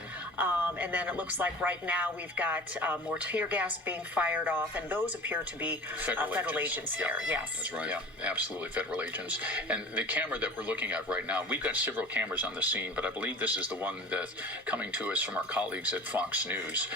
And then it looks like right now we've got more tear gas being fired off, and those appear to be federal agents there. Yes. That's right. Yeah, absolutely, federal agents. And the camera that we're looking at right now, we've got several cameras on the scene, but I believe this is the one that's coming to us from our colleagues at Fox News,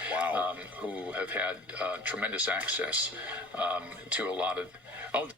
who have had tremendous access to a lot of... Oh,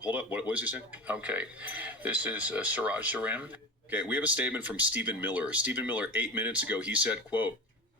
hold up. What was he saying? Okay. This is Siraj Sarim. Okay, we have a statement from Stephen Miller. Stephen Miller, 8 minutes ago, he said, quote,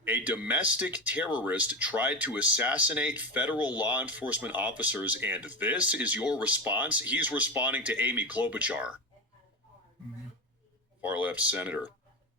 "A domestic terrorist tried to assassinate federal law enforcement officers, and this is your response?" He's responding to Amy Klobuchar, far-left senator.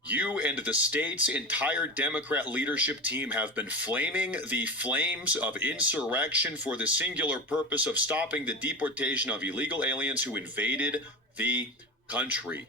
"You and the state's entire Democrat leadership team have been flaming the flames of insurrection for the singular purpose of stopping the deportation of illegal aliens who invaded the country."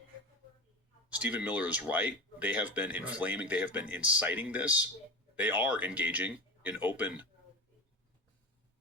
Stephen Miller is right. They have been inflaming, they have been inciting this. They are engaging in open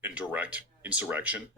and direct insurrection.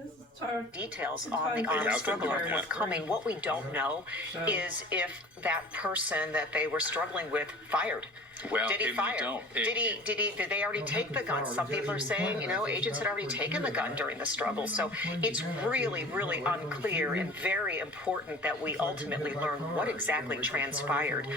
Details on the armed struggle are forthcoming. What we don't know is if that person that they were struggling with fired. Well, did he fire? Did they already take the gun? Some people are saying, agents had already taken the gun during the struggle. So it's really, really unclear and very important that we ultimately learn what exactly transpired.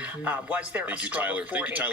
Was there a struggle for a gun?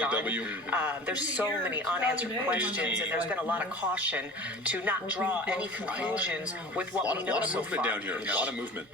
There's so many unanswered questions, and there's been a lot of caution to not draw any conclusions with what we know so far. A lot of movement down here. A lot of movement.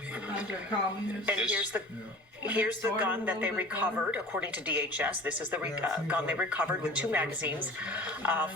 And here's the gun that they recovered, according to DHS. This is the gun they recovered with 2 magazines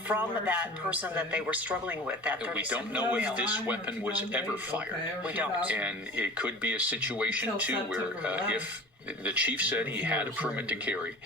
from that person that they were struggling with. We don't know if this weapon was ever fired. We don't. And it could be a situation, too, where if The chief said he had a permit to carry.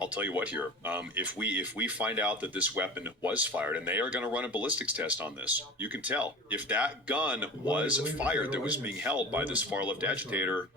I'll tell you what here. If we find out that this weapon was fired, and they are going to run a ballistics test on this, you can tell if that gun was fired that was being held by this far left agitator,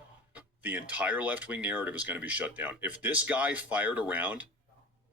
the entire left wing narrative is going to be shut down. If this guy fired a round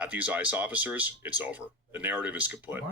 at these ICE officers, it's over. The narrative is kaput.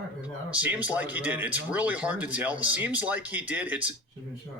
Seems like he did. It's really hard to tell. Seems like he did.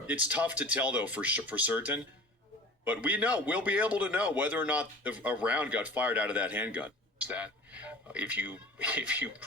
It's tough to tell though for certain. But we'll be able to know whether or not a round got fired out of that handgun. That if you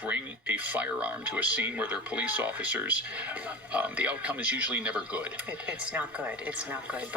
bring a firearm to a scene where there are police officers, the outcome is usually never good. It's not good. It's not good.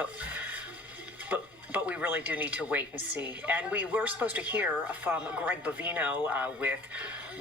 But we really do need to wait and see. And we were supposed to hear from Greg Bovino with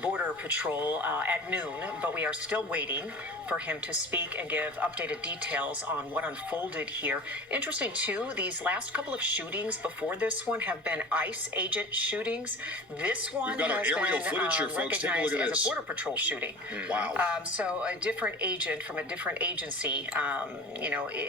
Border Patrol at noon, but we are still waiting for him to speak and give updated details on what unfolded here. Interesting, too, these last couple of shootings before this one have been ICE agent shootings. This one We've got our has aerial been footage here, folks. Take a look recognized at as this. a Border Patrol shooting. Wow. So a different agent from a different agency,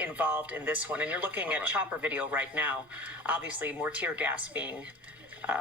involved in this one. And you're looking at chopper video right now. Obviously, more tear gas being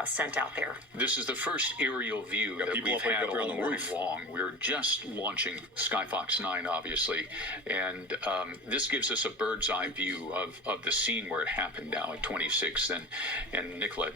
sent out there. This is the first aerial view that we've had all morning long. We're just launching Skyfox 9, obviously, and this gives us a bird's eye view of the scene where it happened now at 26th and Nicollet,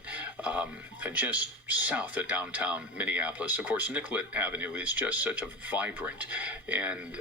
just south of downtown Minneapolis. Of course, Nicollet Avenue is just such a vibrant and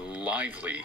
lively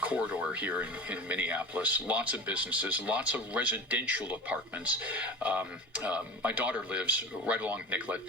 corridor here in Minneapolis. Lots of businesses, lots of residential apartments. My daughter lives right along Nicollet,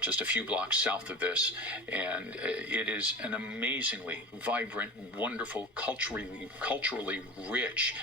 just a few blocks south of this, and it is an amazingly vibrant, wonderful, culturally rich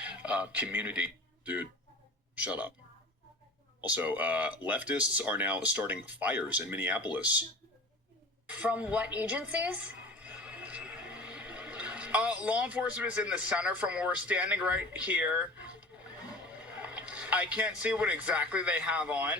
community. Dude, shut up. Also, leftists are now starting fires in Minneapolis. From what agencies? Law enforcement is in the center from where we're standing right here. I can't see what exactly they have on.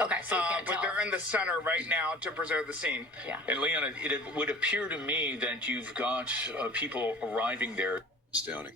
Okay, so you can't but tell. they're in the center right now to preserve the scene. Yeah. And Leon, it would appear to me that you've got people arriving there. Astounding.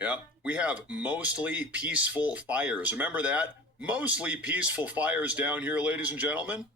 Yeah, we have mostly peaceful fires. Remember that? Mostly peaceful fires down here, ladies and gentlemen.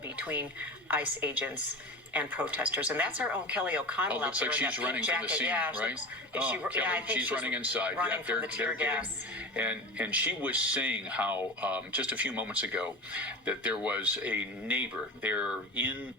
Between ICE agents and protesters, and that's our own Kelly O'Connell. Oh, looks like she's running from the scene, right? Kelly, I think she's running inside. Running from the tear gas. And she was saying how just a few moments ago that there was a neighbor there in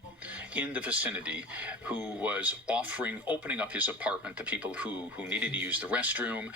the vicinity who was opening up his apartment to people who needed to use the restroom.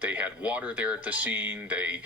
They had water there at the scene. They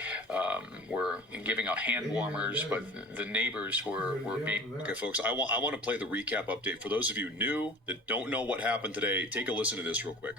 were giving out hand warmers, but the neighbors were being. Okay, folks, I want to play the recap update for those of you new that don't know what happened today. Take a listen to this real quick.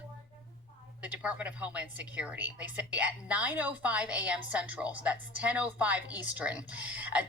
The Department of Homeland Security. They say at 9:05 a.m. Central, so that's 10:05 Eastern,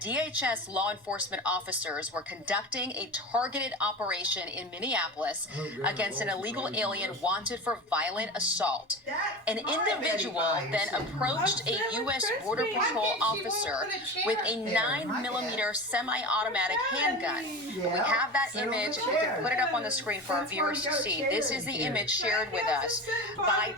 DHS law enforcement officers were conducting a targeted operation in Minneapolis against an illegal alien wanted for violent assault. An individual then approached a U.S. Border Patrol officer with a 9mm semi-automatic handgun. We have that image. If we can put it up on the screen for our viewers to see. This is the image shared with us by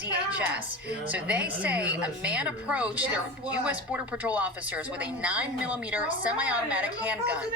DHS. So they say a man approached their U.S. Border Patrol officers with a 9mm semi-automatic handgun.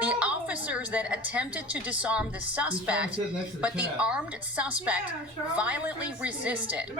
The officers then attempted to disarm the suspect, but the armed suspect violently resisted.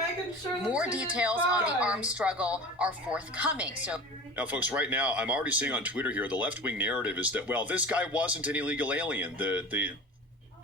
More details on the armed struggle are forthcoming. So now, folks, right now, I'm already seeing on Twitter here, the left-wing narrative is that, well, this guy wasn't an illegal alien. The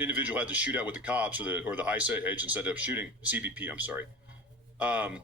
individual had to shoot out with the cops, or the ICE agents ended up shooting CBP. I'm sorry.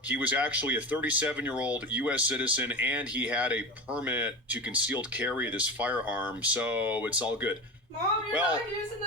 He was actually a 37-year-old U.S. citizen, and he had a permit to concealed carry this firearm, so it's all good. Mom, well,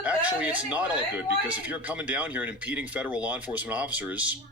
actually, it's not all good, because if you're coming down here and impeding federal law enforcement officers,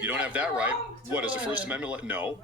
you don't have that right. What, is the First Amendment? No.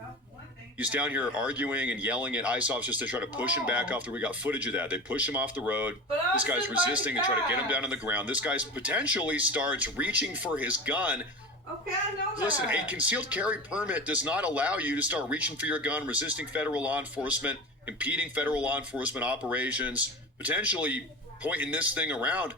He's down here arguing and yelling at ICE officers to try to push him back off the road. We got footage of that. They push him off the road. This guy's resisting and try to get him down on the ground. This guy's potentially starts reaching for his gun. Okay, I know that. Listen, a concealed carry permit does not allow you to start reaching for your gun, resisting federal law enforcement, impeding federal law enforcement operations, potentially pointing this thing around.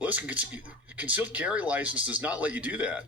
Listen, concealed carry license does not let you do that.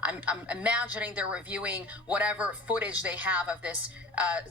I'm imagining they're reviewing whatever footage they have of this,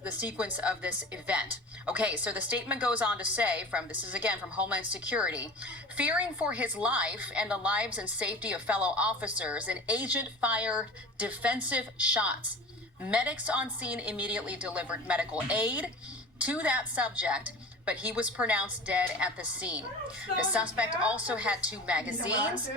the sequence of this event. Okay, so the statement goes on to say, this is again from Homeland Security, fearing for his life and the lives and safety of fellow officers, an agent fired defensive shots. Medics on scene immediately delivered medical aid to that subject, but he was pronounced dead at the scene. The suspect also had 2 magazines,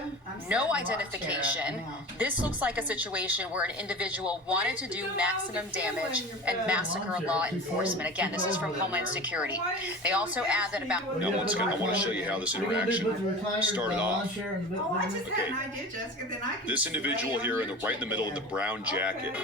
no identification. This looks like a situation where an individual wanted to do maximum damage and massacre law enforcement. Again, this is from Homeland Security. They also add that about... Now, once again, I want to show you how this interaction started off. Okay. This individual here right in the middle in the brown jacket.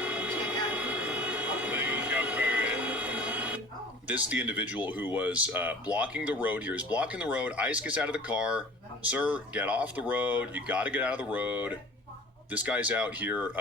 This is the individual who was blocking the road here. He's blocking the road. ICE gets out of the car. Sir, get off the road. You got to get out of the road. This guy's out here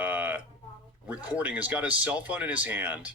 recording. He's got his cell phone in his hand.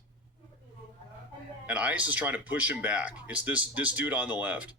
And ICE is trying to push him back. It's this dude on the left.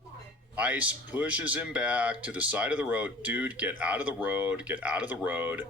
ICE pushes him back to the side of the road. Dude, get out of the road. Get out of the road.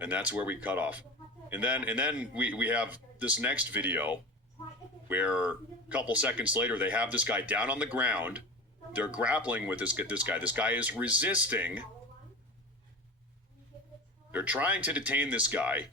And that's where we cut off. And then we have this next video where a couple seconds later they have this guy down on the ground. They're grappling with this guy. This guy is resisting. They're trying to detain this guy.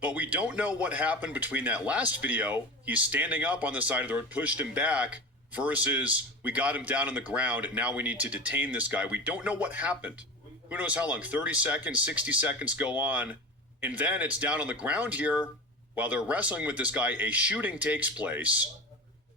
But we don't know what happened between that last video, he's standing up on the side of the road, pushed him back, versus we got him down on the ground, and now we need to detain this guy. We don't know what happened. Who knows how long? 30 seconds, 60 seconds go on, and then it's down on the ground here. While they're wrestling with this guy, a shooting takes place.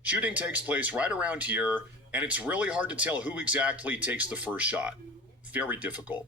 Shooting takes place right around here, and it's really hard to tell who exactly takes the first shot. Very difficult.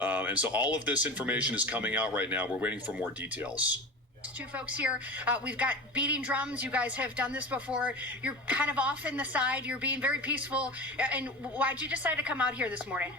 And so all of this information is coming out right now. We're waiting for more details. 2 folks here. We've got beating drums. You guys have done this before. You're kind of off in the side. You're being very peaceful. And why'd you decide to come out here this morning?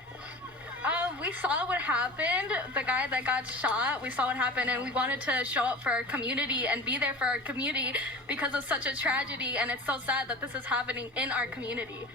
We saw what happened, the guy that got shot, we saw what happened, and we wanted to show up for our community and be there for our community because of such a tragedy, and it's so sad that this is happening in our community.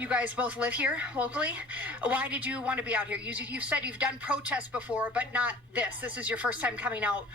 You guys both live here locally. Why did you want to be out here? You've said you've done protests before, but not this. This is your first time coming out,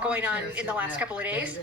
going on in the last couple of days?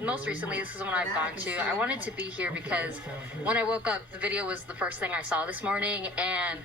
Most recently, this is the one I've gone to. I wanted to be here because when I woke up, the video was the first thing I saw this morning, and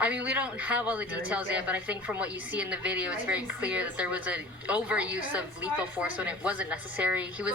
I mean, we don't have all the details yet, but I think from what you see in the video, it's very clear that there was an overuse of lethal force when it wasn't necessary. He was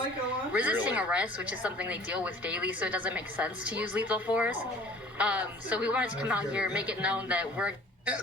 resisting arrest, which is something they deal with daily, so it doesn't make sense to use lethal force. So we wanted to come out here, make it known that we're...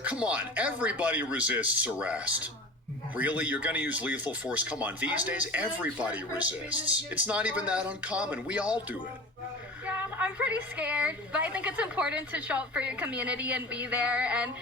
Come on, everybody resists arrest. Really? You're going to use lethal force? Come on, these days everybody resists. It's not even that uncommon. We all do it. Yeah, I'm pretty scared, but I think it's important to show up for your community and be there, and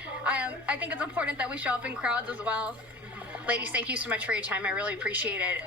I think it's important that we show up in crowds as well. Ladies, thank you so much for your time. I really appreciate it.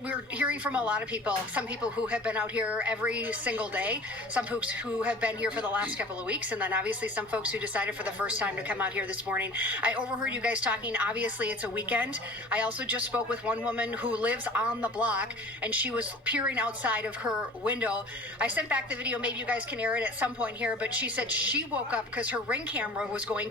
We're hearing from a lot of people, some people who have been out here every single day, some folks who have been here for the last couple of weeks, and then obviously some folks who decided for the first time to come out here this morning. I overheard you guys talking. Obviously, it's a weekend. I also just spoke with one woman who lives on the block, and she was peering outside of her window. I sent back the video. Maybe you guys can air it at some point here, but she said she woke up because her Ring camera was going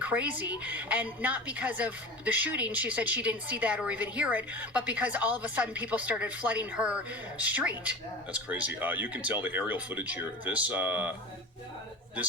crazy, and not because of the shooting. She said she didn't see that or even hear it, but because all of a sudden people started flooding her street. That's crazy. You can tell the aerial footage here. This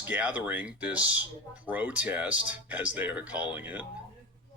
gathering, this protest, as they are calling it,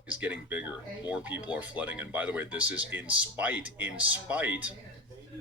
is getting bigger. More people are flooding. And by the way, this is in spite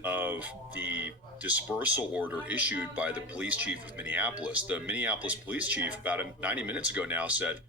of the dispersal order issued by the police chief of Minneapolis. The Minneapolis police chief, about 90 minutes ago now, said,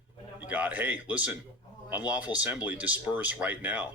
hey, listen, unlawful assembly, disperse right now.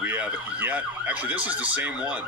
We have actually, this is the same one.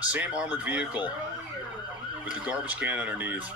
Same armored vehicle with the garbage can underneath,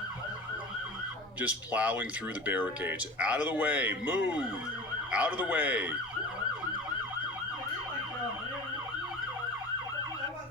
just plowing through the barricades. Out of the way, move, out of the way.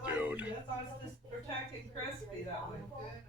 Dude.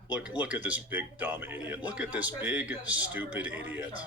Look at this big dumb idiot. Look at this big stupid idiot.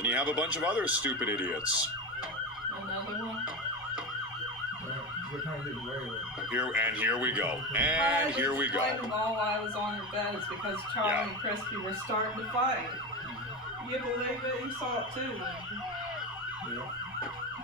And you have a bunch of other stupid idiots. Another one. They're kind of getting away with it. Here we go. And here we go. I explained them all while I was on their beds because Charlie and Crispy were starting to fight. You believe it? You saw it too. Yeah.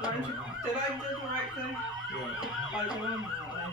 Don't you? Did I do the right thing? Yeah. I won that way.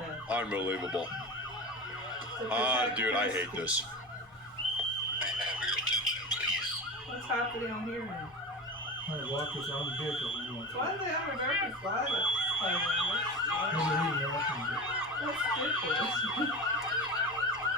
Okay. Unbelievable. Dude, I hate this. What's happening on here now? Trying to block us on the vehicle. Why do they have an American flag? That's ridiculous.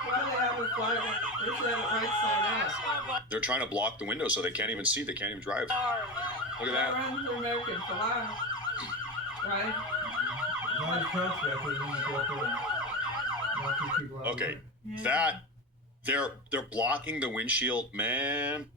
Why do they have a flag? They should have it right side out. They're trying to block the window so they can't even see. They can't even drive. Look at that. Runs the American flag. Right? Not as cops back there when you go up there and knock these people out. Okay, that they're blocking the windshield, man.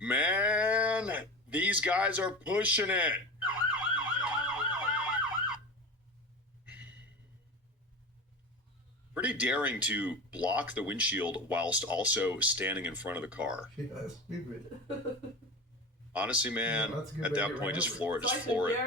Man, these guys are pushing it. Pretty daring to block the windshield whilst also standing in front of the car. Yeah, that's stupid. Honestly, man, Yeah, at that point, just floor it. Just floor it.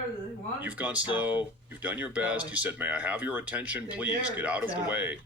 You've gone slow. You've done your best. You said, "May I have your attention, please? Get out of the way."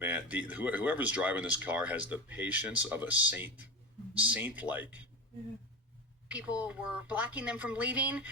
Man, whoever's driving this car has the patience of a saint, saint-like. People were blocking them from leaving.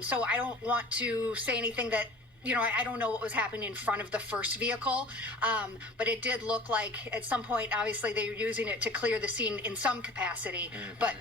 So I don't want to say anything that, I don't know what was happening in front of the first vehicle. But it did look like at some point, obviously, they were using it to clear the scene in some capacity. But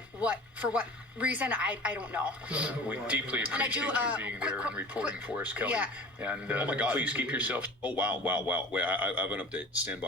for what reason, I don't know. We deeply appreciate you being there and reporting for us, Kelly. Yeah. And oh my God. please keep yourself. Oh, wow. Wait, I have an update. Stand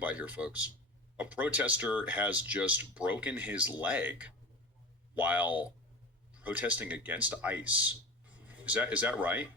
by here, folks. A protester has just broken his leg while protesting against ICE. Is that right?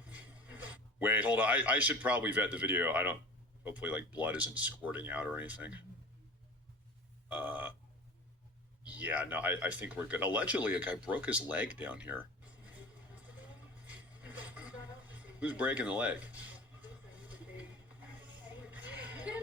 Wait, hold on. I should probably vet the video. Hopefully, like, blood isn't squirting out or anything. Yeah, no, I think we're good. Allegedly, a guy broke his leg down here. Who's breaking the leg?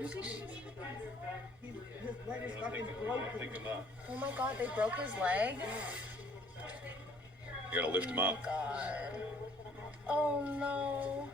His leg is fucking broken. Oh my God, they broke his leg? You gotta lift him up. Oh no.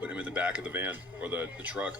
Put him in the back of the van or the truck.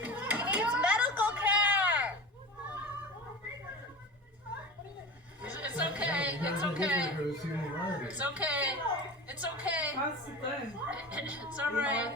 He needs medical care. It's okay. It's okay. It's okay. It's okay. That's the thing. It's all right.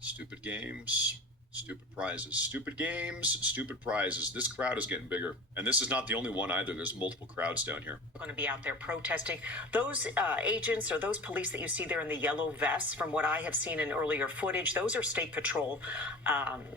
Stupid games, stupid prizes. Stupid games, stupid prizes. This crowd is getting bigger. And this is not the only one either. There's multiple crowds down here. Going to be out there protesting. Those agents or those police that you see there in the yellow vests, from what I have seen in earlier footage, those are State Patrol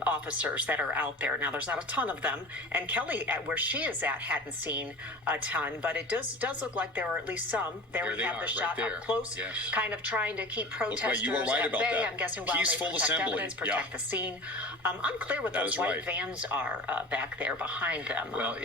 officers that are out there. Now, there's not a ton of them, and Kelly, at where she is at, hadn't seen a ton, but it does look like there are at least some. There we have the shot up close, kind of trying to keep protesters you were right at about bay. that. I'm guessing while Peaceful they protect assembly. evidence, protect the scene. Unclear what those white vans are back there behind them. Well,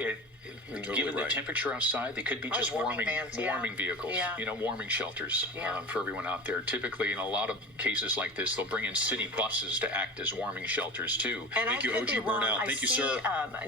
given the temperature outside, they could be just warming vehicles, warming shelters for everyone out there. Typically, in a lot of cases like this, they'll bring in city buses to act as warming shelters too. And Thank you, OG Burnout. Thank you, sir.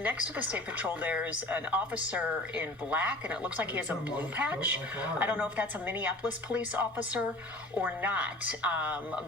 Next to the State Patrol, there's an officer in black, and it looks like he has a blue patch. I don't know if that's a Minneapolis police officer or not,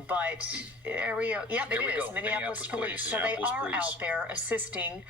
but there we go. Yep, it is Minneapolis Police. So they are out there assisting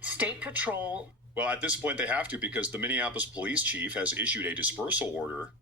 State Patrol. Well, at this point, they have to because the Minneapolis police chief has issued a dispersal order,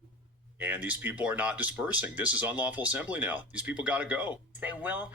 and these people are not dispersing. This is unlawful assembly now. These people got to go. They will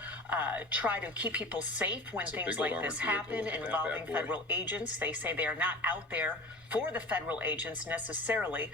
try to keep people safe when things like this happen involving federal agents. They say they are not out there for the federal agents necessarily,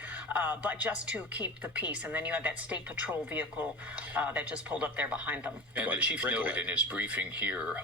but just to keep the peace. And then you have that State Patrol vehicle that just pulled up there behind them. And the chief noted in his briefing here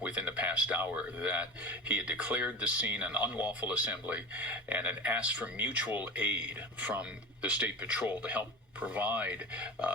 within the past hour that he had declared the scene an unlawful assembly and had asked for mutual aid from the State Patrol to help provide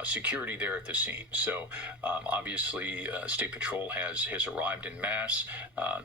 security there at the scene. So obviously, State Patrol has arrived en masse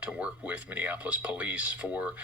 to work with Minneapolis police for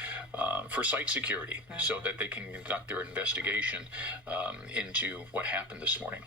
site security, so that they can conduct their investigation into what happened this morning.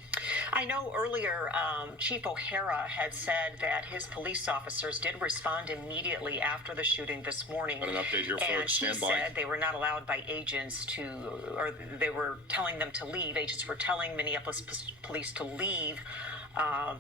I know earlier Chief O'Hara had said that his police officers did respond immediately after the shooting this morning. Got an update here, and folks. Stand he by. said they were not allowed by agents to, or they were telling them to leave. Agents were telling Minneapolis police to leave.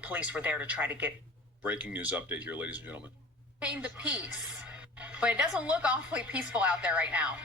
Police were there to try to get. Breaking news update here, ladies and gentlemen. Maintain the peace, but it doesn't look awfully peaceful out there right now.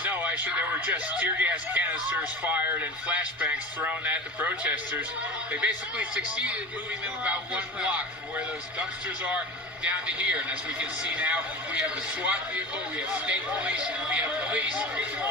No, actually, there were just tear gas canisters fired and flashbangs thrown at the protesters. They basically succeeded in moving them about 1 block from where those dumpsters are down to here. And as we can see now, we have the SWAT vehicle, we have state police, and we have police.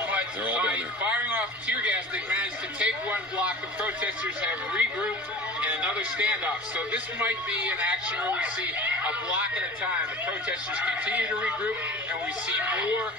But by firing off tear gas, they managed to take 1 block. The protesters have regrouped in another standoff. So this might be an action where we see a block at a time. The protesters continue to regroup, and we see more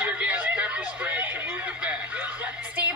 tear gas, pepper spray to move them back. Steve,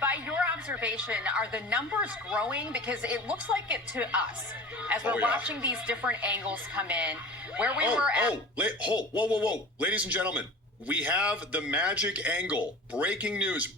by your observation, are the numbers growing? Because it looks like it to us as we're watching these different angles come in. Where we were at. Whoa. Ladies and gentlemen, we have the magic angle. Breaking news.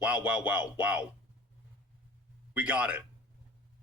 Wow. We got it.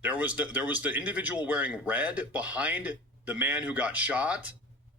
There was the individual wearing red behind the man who got shot.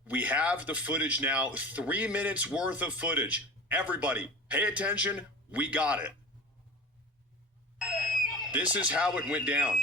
We have the footage now, 3 minutes worth of footage. Everybody, pay attention. We got it. This is how it went down.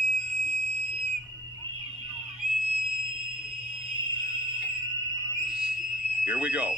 Here we go.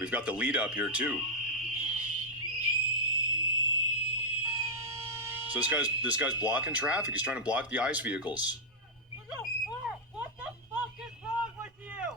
We've got the lead up here too. So this guy's blocking traffic. He's trying to block the ICE vehicles. What the fuck is wrong with you?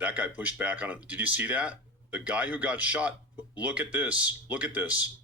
That guy pushed back on it. Did you see that? The guy who got shot. Look at this. Look at this.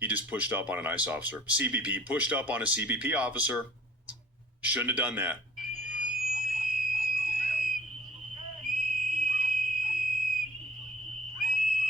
He just pushed up on an ICE officer. CBP pushed up on a CBP officer. Shouldn't have done that.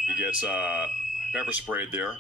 He gets pepper sprayed there.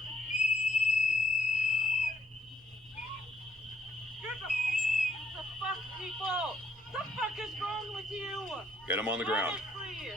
The fuck, people? The fuck is wrong with you? Get him on the ground. Honestly.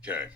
Okay.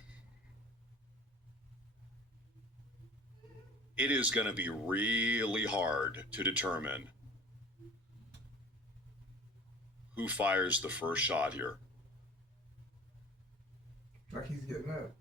It is going to be really hard to determine who fires the first shot here. Like he's getting up.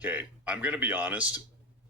Okay, I'm going to be honest.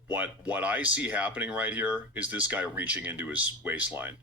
What I see happening right here is this guy reaching into his waistline.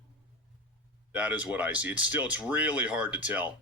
That is what I see. It's really hard to tell.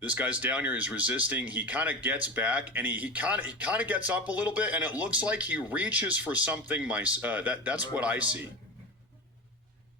This guy's down here, he's resisting. He kind of gets back, and he kind of gets up a little bit, and it looks like he reaches for something. That's what I see.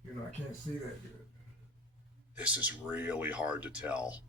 You know, I can't see that good. This is really hard to tell.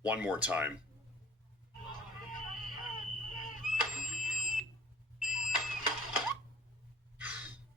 One more time.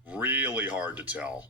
Really hard to tell.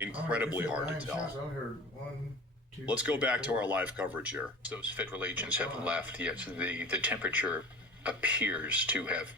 Incredibly hard to tell. I heard 1, 2. Let's go back to our live coverage here. Those federal agents have left, yet the temperature appears to have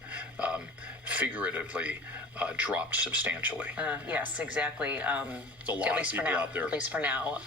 figuratively dropped substantially. Yes, exactly. It's a lot of people out there. At least for now.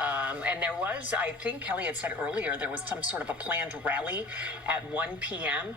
And there was, I think Kelly had said earlier, there was some sort of a planned rally at 1 p.m.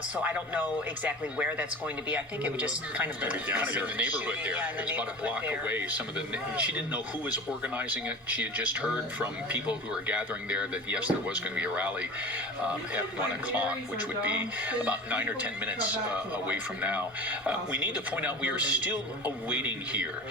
So I don't know exactly where that's going to be. I think it would just kind of be down in the neighborhood there. It's about a block away. She didn't know who was organizing it. She had just heard from people who were gathering there that yes, there was going to be a rally at 1 o'clock, which would be about 9 or 10 minutes away from now. We need to point point out we are still awaiting here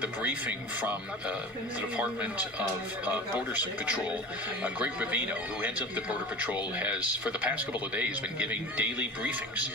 the briefing from the Department of Border Patrol. Greg Bavino, who heads up the Border Patrol, has for the past couple of days been giving daily briefings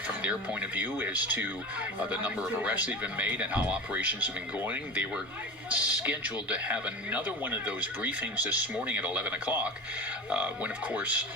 from their point of view as to the number of arrests they've been made and how operations have been going. They were scheduled to have another one of those briefings this morning at 11 o'clock when, of course,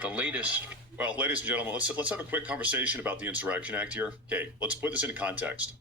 the latest... Well, ladies and gentlemen, let's have a quick conversation about the Insurrection Act here. Okay, let's put this into context.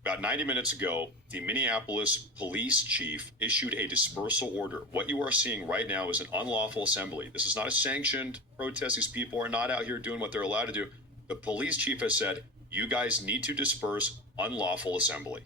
About 90 minutes ago, the Minneapolis police chief issued a dispersal order. What you are seeing right now is an unlawful assembly. This is not a sanctioned protest. These people are not out here doing what they're allowed to do. The police chief has said, you guys need to disperse unlawful assembly.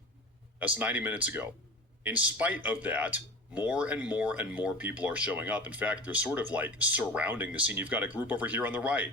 That's 90 minutes ago. In spite of that, more and more and more people are showing up. In fact, they're sort of like surrounding the scene. You've got a group over here on the right,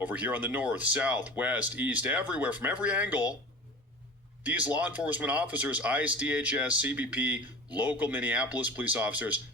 over here on the north, south, west, east, everywhere, from every angle. These law enforcement officers, ICE, DHS, CBP, local Minneapolis police officers,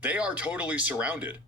they are totally surrounded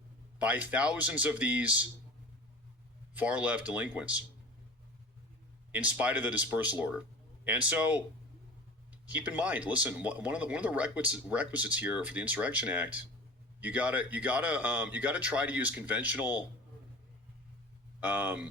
by thousands of these far-left delinquents in spite of the dispersal order. And so keep in mind, listen, one of the requisites here for the Insurrection Act, you gotta try to use conventional law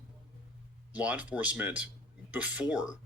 enforcement before.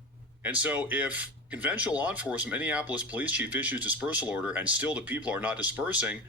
And so if conventional law enforcement, Minneapolis police chief issues dispersal order and still the people are not dispersing,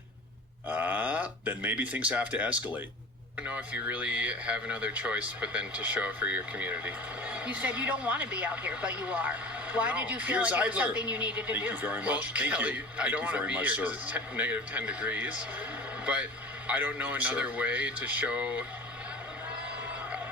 then maybe things have to escalate. I don't know if you really have another choice but then to show up for your community. You said you don't want to be out here, but you are. Why did you feel Here's like it was Idler. something you needed to do? Thank you very much. Well, Thank Kelly, you. I don't want to very be much, here sir. because it's negative 10 degrees, but I don't know another way to show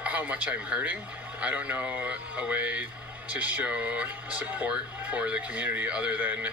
how much I'm hurting. I don't know a way to show support for the community other than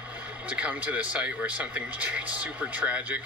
to come to the site where something super tragic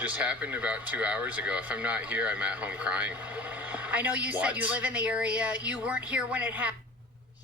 just happened about 2 hours ago. If I'm not here, I'm at home crying. I know you said you live in the area. You weren't here when it happened.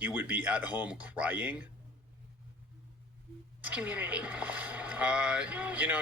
You would be at home crying? Community.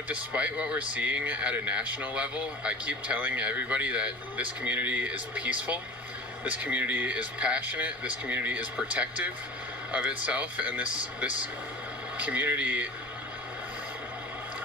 Despite what we're seeing at a national level, I keep telling everybody that this community is peaceful, this community is passionate, this community is protective of itself, and this community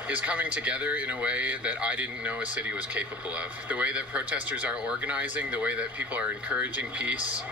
is coming together in a way that I didn't know a city was capable of. The way that protesters are organizing, the way that people are encouraging peace.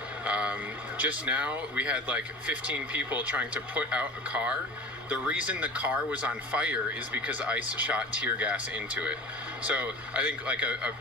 Just now, we had like 15 people trying to put out a car. The reason the car was on fire is because ICE shot tear gas into it. So I think like a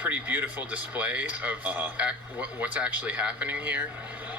pretty beautiful display of what's actually happening here.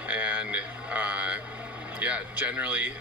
And generally,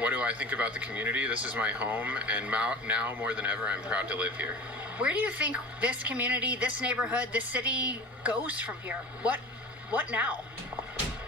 what do I think about the community? This is my home, and now more than ever, I'm proud to live here. Where do you think this community, this neighborhood, this city goes from here? What now?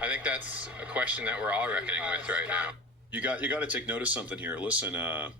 I think that's a question that we're all reckoning with right now. You got to take notice of something here. Listen,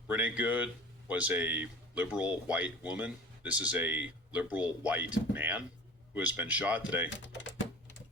Renee Good was a liberal white woman. This is a liberal white man who has been shot today.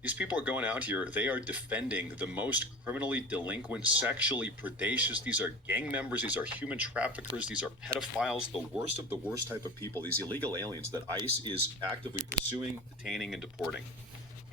These people are going out here. They are defending the most criminally delinquent, sexually predacious. These are gang members. These are human traffickers. These are pedophiles, the worst of the worst type of people. These illegal aliens that ICE is actively pursuing, detaining, and deporting.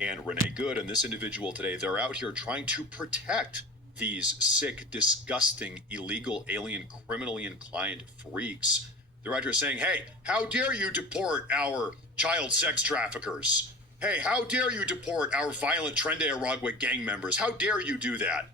And Renee Good and this individual today, they're out here trying to protect these sick, disgusting, illegal, alien, criminally inclined freaks. They're out here saying, hey, how dare you deport our child sex traffickers? Hey, how dare you deport our violent Trende Aragua gang members? How dare you do that?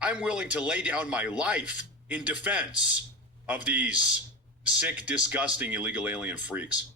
I'm willing to lay down my life in defense of these sick, disgusting, illegal alien freaks.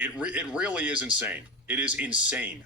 It really is insane. It is insane.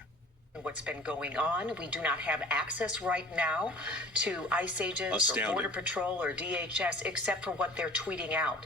What's been going on. We do not have access right now to ICE agents or Border Patrol or DHS except for what they're tweeting out.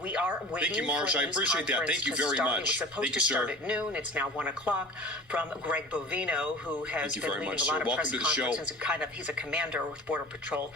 We are waiting Thank you, Marsh. for a I news appreciate that. Thank you very start. much. It was supposed Thank to you, start sir. at noon. It's now 1 o'clock from Greg Bovino, who has been leading a lot of press conferences. He's a commander with Border Patrol.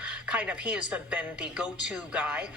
He has been the go-to guy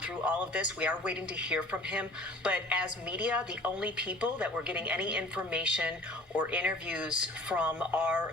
through all of this. We are waiting to hear from him. But as media, the only people that we're getting any information or interviews from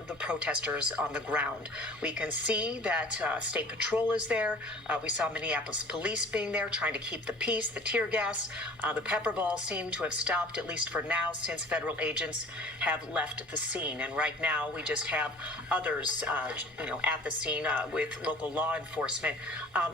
the protesters on the ground. We can see that State Patrol is there. We saw Minneapolis police being there, trying to keep the peace. The tear gas, the pepper balls seem to have stopped, at least for now, since federal agents have left the scene. And right now, we just have others, at the scene with local law enforcement.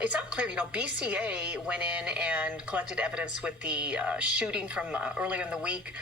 It's unclear. BCA went in and collected evidence with the shooting from earlier in the week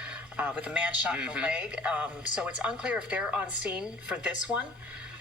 with a man shot in the leg. So it's unclear if they're on scene for this one,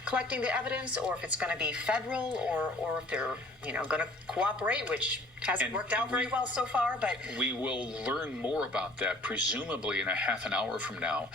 collecting the evidence, or if it's going to be federal, or if they're going to cooperate, which hasn't worked out very well so far. But we will learn more about that presumably in a half an hour from now.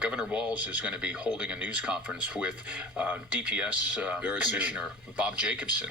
Governor Walz is going to be holding a news conference with DPS Commissioner Bob Jacobson,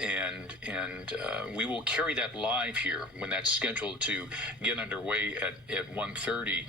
and we will carry that live here when that's scheduled to get underway at 1:30.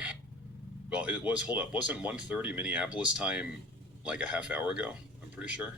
Well, it was, hold up, wasn't 1:30 Minneapolis time like a half hour ago? I'm pretty sure.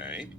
Okay.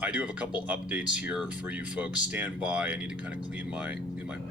I do have a couple updates here for you folks. Stand by. I need to kind of clean my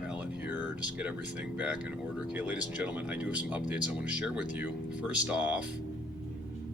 palette here, just get everything back in order. Okay, ladies and gentlemen, I do have some updates I want to share with you. First off,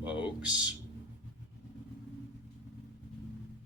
folks.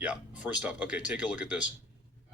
Yeah, first off, okay, take a look at this.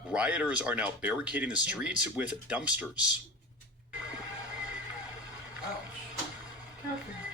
Rioters are now barricading the streets with dumpsters.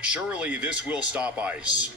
Surely this will stop ICE.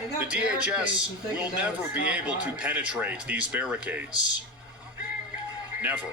The DHS will never be able to penetrate these barricades. Never.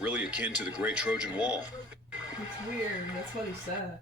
Really akin to the Great Trojan Wall. It's weird. That's what he said.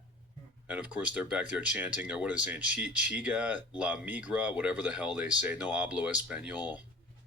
And of course, they're back there chanting what are they saying? Chiga, la migra, whatever the hell they say. No hablo español.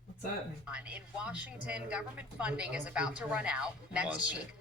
What's that mean? In Washington, government funding is about to run out next week.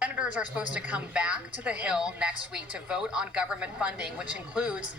Senators are supposed to come back to the Hill next week to vote on government funding, which includes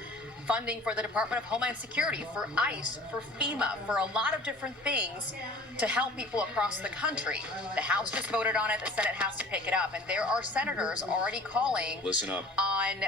funding for the Department of Homeland Security, for ICE, for FEMA, for a lot of different things to help people across the country. The House just voted on it. The Senate has to pick it up. And there are senators already calling Listen up. on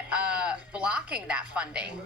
blocking that funding,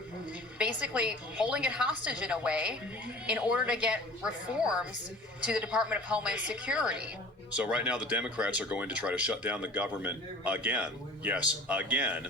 basically holding it hostage in a way in order to get reforms to the Department of Homeland Security. So right now the Democrats are going to try to shut down the government again. Yes, again,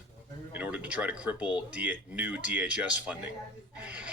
in order to try to cripple new DHS funding.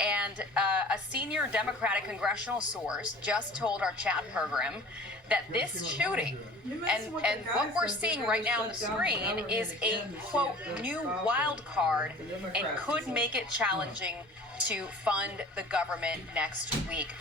And a senior Democratic congressional source just told our chat program that this shooting and what we're seeing right now on the screen is a, quote, new wild card and could make it challenging to fund the government next week.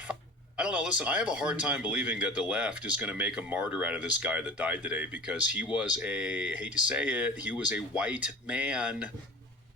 I don't know. Listen, I have a hard time believing that the left is going to make a martyr out of this guy that died today, because he was I hate to say it, he was a white man.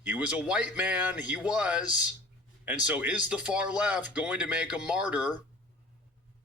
He was a white man. He was. And so is the far left going to make a martyr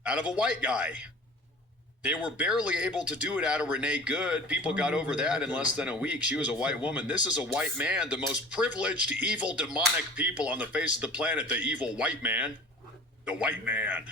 out of a white guy? They were barely able to do it out of Renee Good. People got over that in less than a week. She was a white woman. This is a white man, the most privileged, evil, demonic people on the face of the planet, the evil white man. The white man.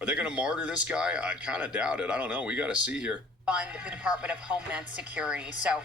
Are they going to martyr this guy? I kind of doubt it. I don't know. We got to see here. Fund the Department of Homeland Security. So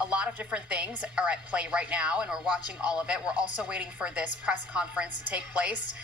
a lot of different things are at play right now, and we're watching all of it. We're also waiting for this press conference to take place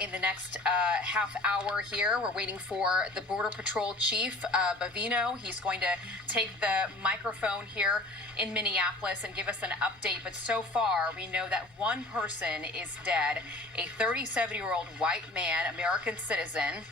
in the next half hour here. We're waiting for the Border Patrol Chief, Bavino. He's going to take the microphone here in Minneapolis and give us an update. But so far, we know that one person is dead, a 37-year-old white man, American citizen.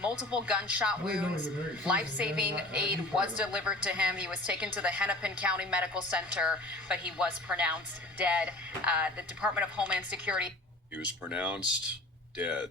Multiple gunshot wounds. Life-saving aid was delivered to him. He was taken to the Hennepin County Medical Center, but he was pronounced dead. The Department of Homeland Security. He was pronounced dead.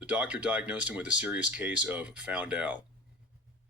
The doctor diagnosed him with a serious case of found out.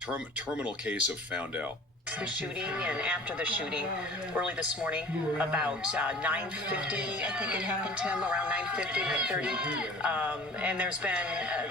Terminal case of found out. The shooting, and after the shooting, early this morning, about 9:50, I think it happened to him, around 9:50, 9:30. And there's been,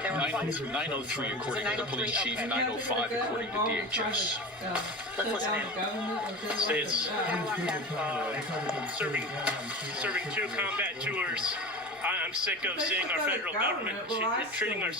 there were 9:03 according to the police chief, 9:05 according to DHS. Let's listen in. States serving 2 combat tours. I'm sick of seeing our federal government treating our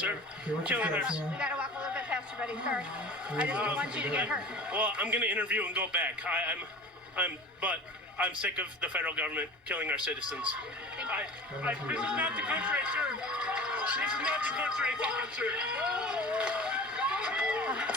killing our. You gotta walk a little bit faster, buddy. Sorry. I just don't want you to get hurt. Well, I'm gonna interview and go back. But I'm sick of the federal government killing our citizens. This is not the country I serve. This is not the country I fucking serve.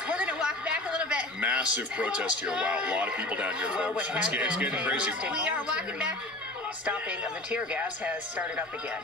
We're going to walk back a little bit. Massive protest here. Wow, a lot of people down here, Well, folks. what It's getting crazy. We are walking back. Stopping of the tear gas has started up again.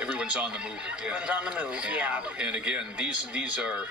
Everyone's on the move. Everyone's on the move, yeah. And again, these are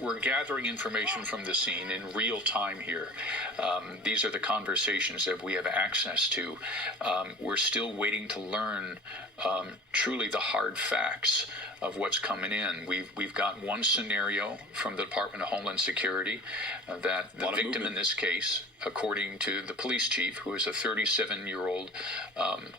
we're gathering information from the scene in real time here. These are the conversations that we have access to. We're still waiting to learn truly the hard facts of what's coming in. We've got one scenario from the Department of Homeland Security that the victim in this case, according to the police chief, who is a 37-year-old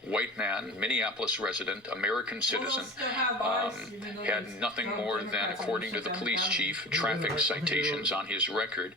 white man, Minneapolis resident, American citizen, had nothing more than, according to the police chief, traffic citations on his record.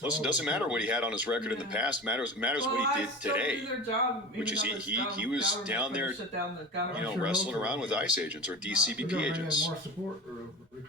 Listen, doesn't matter what he had on his record in the past. Matters what he did today, which is he was down there, wrestling around with ICE agents or DCBP agents.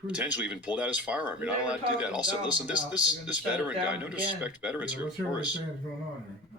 Potentially even pulled out his firearm. You're not allowed to do that. Also, listen, this veteran guy, no disrespect to veterans here, of course.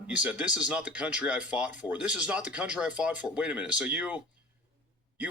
He said, "This is not the country I fought for. This is not the country I fought for." Wait a minute. So you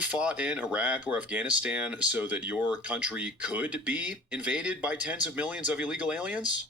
fought in Iraq or Afghanistan so that your country could be invaded by tens of millions of illegal aliens?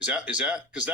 Is that because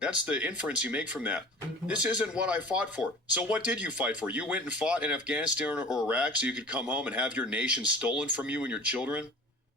that's the inference you make from that. This isn't what I fought for. So what did you fight for? You went and fought in Afghanistan or Iraq so you could come home and have your nation stolen from you and your children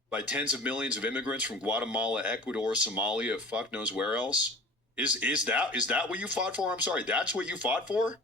by tens of millions of immigrants from Guatemala, Ecuador, Somalia, fuck knows where else? Is that what you fought for? I'm sorry, that's what you fought for?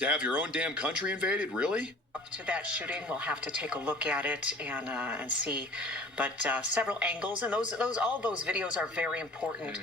To have your own damn country invaded? Really? Up to that shooting, we'll have to take a look at it and see. But several angles, and all those videos are very important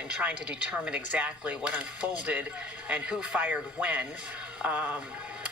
in trying to determine exactly what unfolded and who fired when.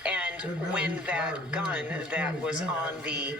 And when that gun that was on the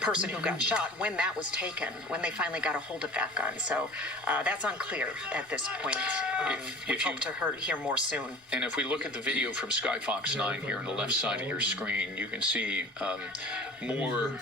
person who got shot, when that was taken, when they finally got a hold of that gun. So that's unclear at this point. We hope to hear more soon. And if we look at the video from Skyfox 9 here on the left side of your screen, you can see more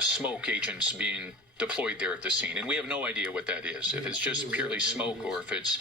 smoke agents being deployed there at the scene, and we have no idea what that is. If it's just purely smoke, or if it's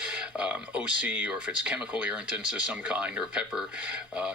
OC, or if it's chemical irritants of some kind, or pepper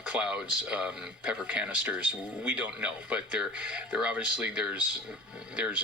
clouds, pepper canisters, we don't know. But there obviously there's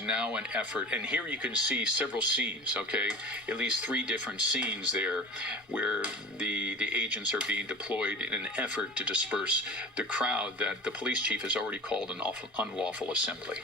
now an effort, and here you can see several scenes. Okay, at least 3 different scenes there where the agents are being deployed in an effort to disperse the crowd that the police chief has already called an unlawful assembly.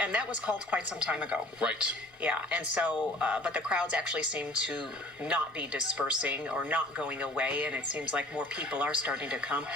And that was called quite some time ago. Right. Yeah, and so, but the crowds actually seem to not be dispersing or not going away, and it seems like more people are starting to come.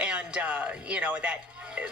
And,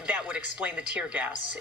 that would explain the tear gas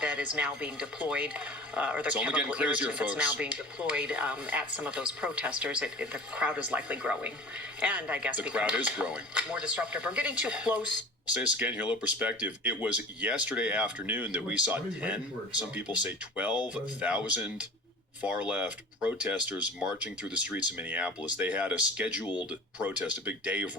that is now being deployed, or the chemical irritant that's now being deployed at some of those protesters. The crowd is likely growing. And I guess the crowd is growing. More disruptive. We're getting too close. I'll say this again here, a little perspective. It was yesterday afternoon that we saw 10, some people say 12,000 far-left protesters marching through the streets of Minneapolis. They had a scheduled protest, a big day of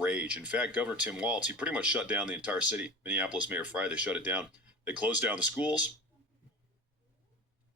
rage. In fact, Governor Tim Walz, he pretty much shut down the entire city. Minneapolis Mayor Friday, they shut it down. They closed down the schools.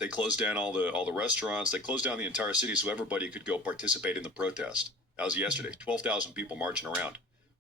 They closed down all the restaurants. They closed down the entire city so everybody could go participate in the protest. That was yesterday, 12,000 people marching around.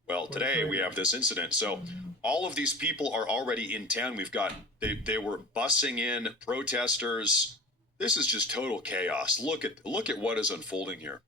Well, today we have this incident. So all of these people are already in town. We've got, they were busing in protesters. This is just total chaos. Look at what is unfolding here.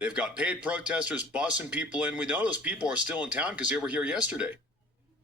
They've got paid protesters busing people in. We know those people are still in town because they were here yesterday.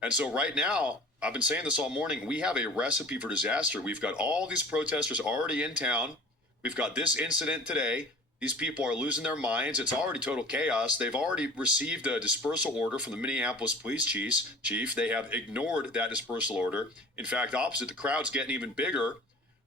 And so right now, I've been saying this all morning, we have a recipe for disaster. We've got all these protesters already in town. We've got this incident today. These people are losing their minds. It's already total chaos. They've already received a dispersal order from the Minneapolis police chief. They have ignored that dispersal order. In fact, opposite, the crowd's getting even bigger.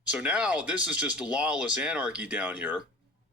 So now this is just lawless anarchy down here.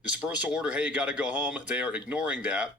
Dispersal order, hey, you got to go home. They are ignoring that.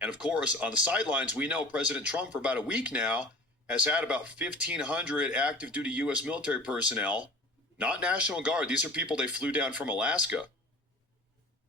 And of course, on the sidelines, we know President Trump for about a week now has had about 1,500 active duty U.S. military personnel, not National Guard. These are people they flew down from Alaska.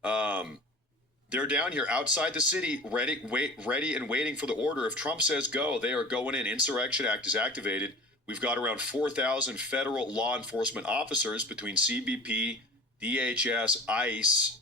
They're down here outside the city, ready and waiting for the order. If Trump says go, they are going in. Insurrection Act is activated. We've got around 4,000 federal law enforcement officers between CBP, DHS, ICE,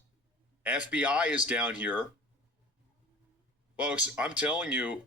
FBI is down here. Folks, I'm telling you,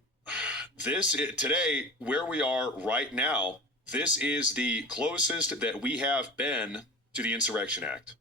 Today, where we are right now, this is the closest that we have been to the Insurrection Act.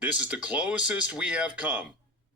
This is the closest we have come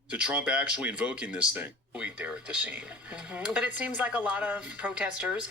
to Trump actually invoking this thing. There at the scene. But it seems like a lot of protesters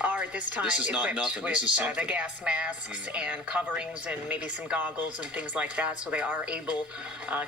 are at this time equipped with the gas masks and coverings and maybe some goggles and things like that, so they are able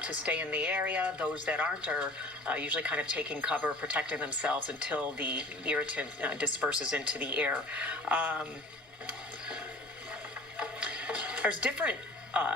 to stay in the area. Those that aren't are usually kind of taking cover, protecting themselves until the irritant disperses into the air. There's different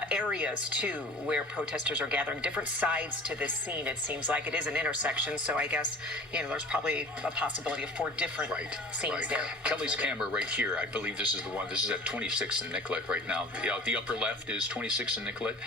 areas, too, where protesters are gathering, different sides to this scene. It seems like it is an intersection, so I guess, there's probably a possibility of 4 different scenes there. Kelly's camera right here, I believe this is the one. This is at 26th and Nicollet right now. The upper left is 26th and Nicollet.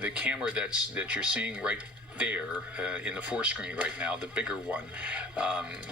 The camera that you're seeing right there in the 4-screen right now, the bigger one.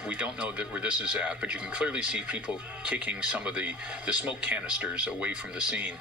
We don't know where this is at, but you can clearly see people kicking some of the smoke canisters away from the scene.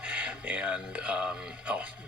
And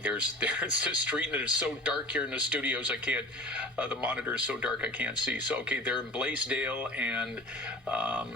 there's the street, and it's so dark here in the studios. I can't. The monitor is so dark I can't see. So okay, they're in Blaisdell and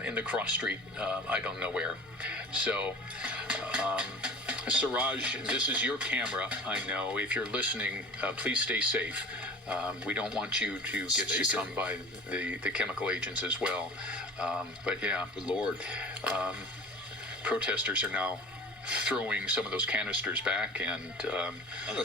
in the cross street. I don't know where. So. Siraj, this is your camera. I know. If you're listening, please stay safe. We don't want you to get succumbed by the chemical agents as well. But yeah, good Lord, protesters are now throwing some of those canisters back, and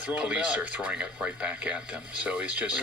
police are throwing it right back at them. So it's just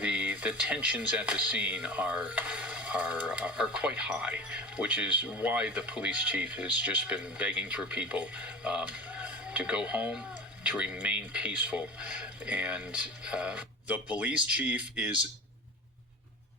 the tensions at the scene are quite high, which is why the police chief has just been begging for people to go home, to remain peaceful. And the police chief is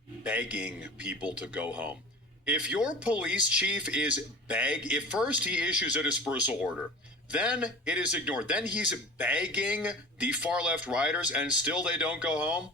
begging people to go home. If your police chief is if first he issues a dispersal order, then it is ignored, then he's begging the far left rioters and still they don't go home,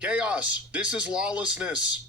chaos. This is lawlessness.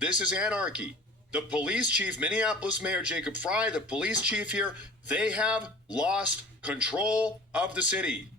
This is anarchy. The police chief, Minneapolis Mayor Jacob Frey, the police chief here, they have lost control of the city.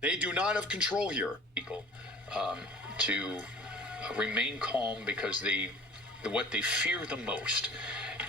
They do not have control here. People to remain calm, because what they fear the most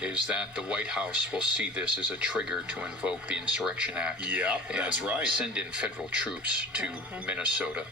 is that the White House will see this as a trigger to invoke the Insurrection Act. Yeah, that's right. Send in federal troops to Minnesota.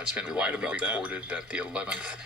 It's been widely reported that the 11th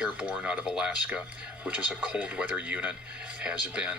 Airborne out of Alaska, which is a cold weather unit, has been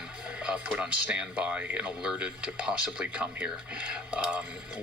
put on standby and alerted to possibly come here.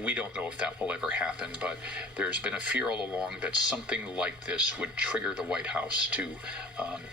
We don't know if that will ever happen, but there's been a fear all along that something like this would trigger the White House to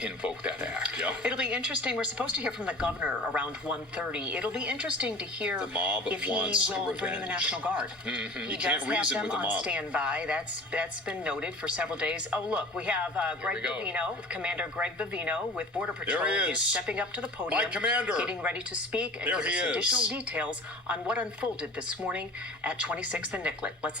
invoke that act. Yep. It'll be interesting. We're supposed to hear from the governor around 1:30. It'll be interesting to hear if he will bring in the National Guard. He does have them on standby. That's been noted for several days. Oh, look, we have Greg Bavino, Commander Greg Bavino with Border Patrol. He is stepping up to the podium, getting ready to speak and give us additional details on what unfolded this morning at 26th and Nicollet. Let's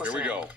listen. Here we go.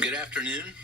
Good afternoon.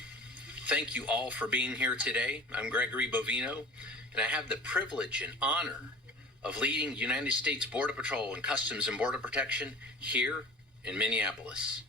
Thank you all for being here today. I'm Gregory Bovino, and I have the privilege and honor of leading United States Border Patrol and Customs and Border Protection here in Minneapolis.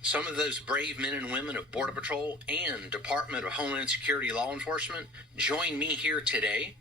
Some of those brave men and women of Border Patrol and Department of Homeland Security law enforcement join me here today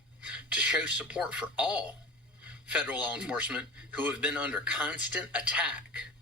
to show support for all federal law enforcement who have been under constant attack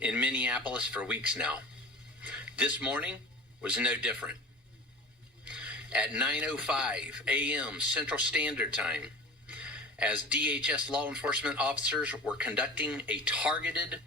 in Minneapolis for weeks now. This morning was no different. At 9:05 a.m. Central Standard Time, as DHS law enforcement officers were conducting a targeted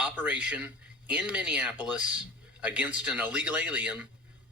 operation in Minneapolis against an illegal alien,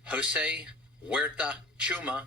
Jose Huerta Chuma.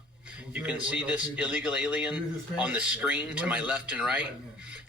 You can see this illegal alien on the screen to my left and right.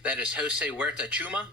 That is Jose Huerta Chuma,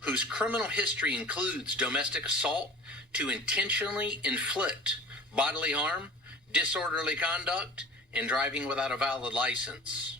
whose criminal history includes domestic assault to intentionally inflict bodily harm, disorderly conduct, and driving without a valid license.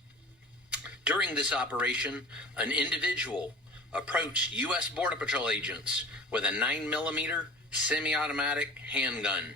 During this operation, an individual approached U.S. Border Patrol agents with a 9mm semi-automatic handgun.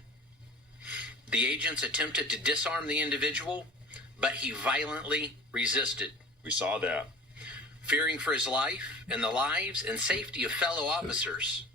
The agents attempted to disarm the individual, but he violently resisted. We saw that. Fearing for his life and the lives and safety of fellow officers,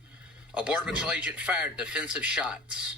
a Border Patrol agent fired defensive shots.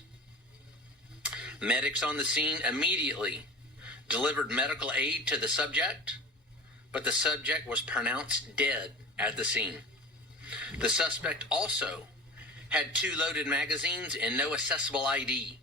Medics on the scene immediately delivered medical aid to the subject, but the subject was pronounced dead at the scene. The suspect also had 2 loaded magazines and no accessible ID.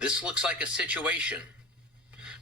This looks like a situation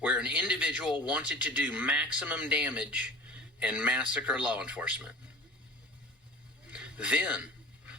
where an individual wanted to do maximum damage and massacre law enforcement. Then,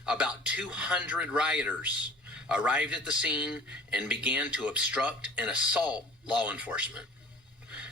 about 200 rioters arrived at the scene and began to obstruct and assault law enforcement.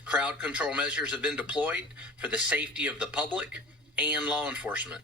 Crowd control measures have been deployed for the safety of the public and law enforcement.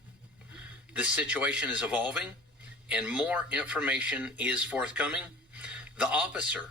This situation is evolving, and more information is forthcoming. The officer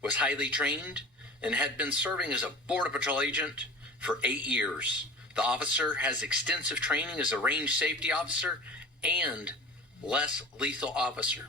was highly trained and had been serving as a Border Patrol agent for 8 years. The officer has extensive training as a range safety officer and less lethal officer.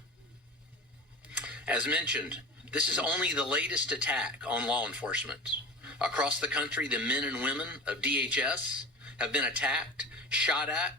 As mentioned, this is only the latest attack on law enforcement. Across the country, the men and women of DHS have been attacked, shot at,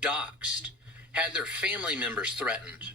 doxxed, had their family members threatened.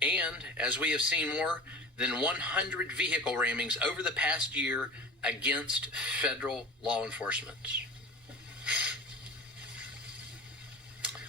And, as we have seen, more than 100 vehicle rammings over the past year against federal law enforcement.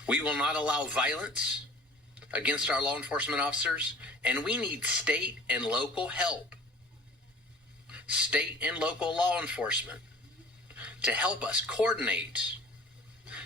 We will not allow violence against our law enforcement officers, and we need state and local help, state and local law enforcement, to help us coordinate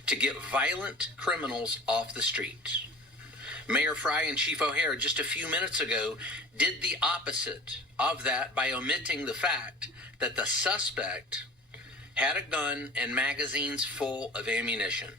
to get violent criminals off the streets. Mayor Fry and Chief O'Hara just a few minutes ago did the opposite of that by omitting the fact that the suspect had a gun and magazines full of ammunition.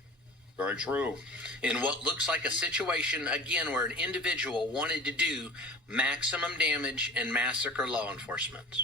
Very true. In what looks like a situation, again, where an individual wanted to do maximum damage and massacre law enforcement.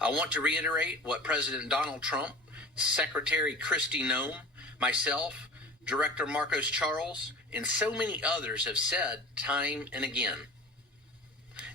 I want to reiterate what President Donald Trump, Secretary Kristi Noem, myself, Director Marcos Charles, and so many others have said time and again.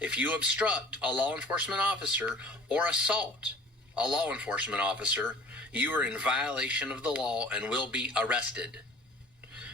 If you obstruct a law enforcement officer or assault a law enforcement officer, you are in violation of the law and will be arrested.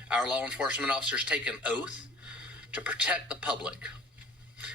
Our law enforcement officers take an oath to protect the public.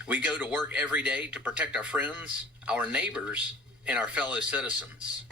We go to work every day to protect our friends, our neighbors, and our fellow citizens.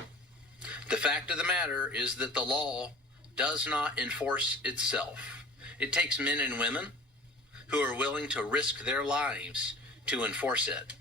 The fact of the matter is that the law does not enforce itself. It takes men and women who are willing to risk their lives to enforce it.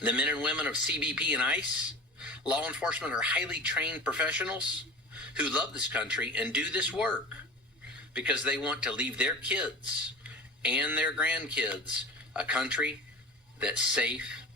The men and women of CBP and ICE, law enforcement, are highly trained professionals who love this country and do this work because they want to leave their kids and their grandkids a country that's safe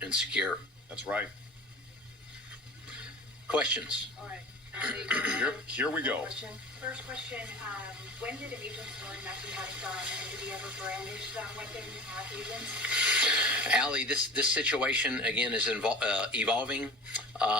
and secure. That's right. Questions? All right. Here we go. First question, when did agents learn that he had a gun, and did he ever brandish that weapon at agents? Allie, this situation, again, is evolving.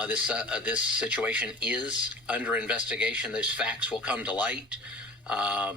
This situation is under investigation. Those facts will come to light.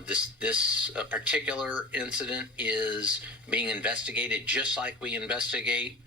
This particular incident is being investigated just like we investigate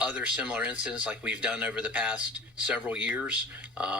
other similar incidents like we've done over the past several years.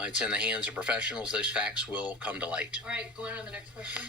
It's in the hands of professionals. Those facts will come to light. All right, going on to the next question.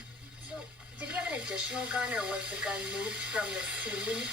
So, did he have an additional gun, or was the gun moved from the scene?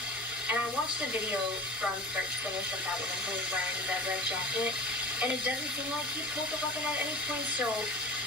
And I watched the video from start to finish of that woman who was wearing the red jacket, and it doesn't seem like he pulled the weapon at any point. So,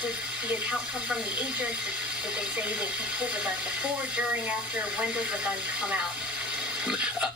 did the account come from the agents? Did they say that he pulled the gun before, during, after? When does the gun come out?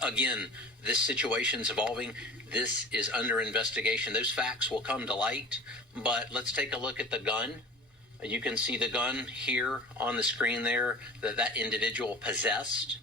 Again, this situation's evolving. This is under investigation. Those facts will come to light. But let's take a look at the gun. You can see the gun here on the screen there that individual possessed.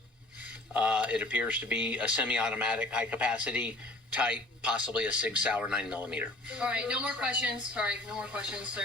It appears to be a semi-automatic, high-capacity type, possibly a Sig Sauer 9mm. All right, no more questions. Sorry, no more questions, sir.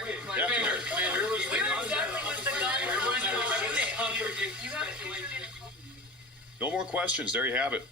No more questions. There you have it.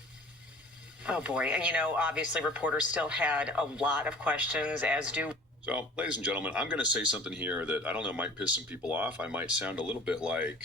Oh, boy. And, obviously reporters still had a lot of questions, as do. So, ladies and gentlemen, I'm going to say something here that I don't know might piss some people off. I might sound a little bit like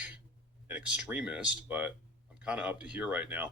an extremist, but I'm kind of up to here right now.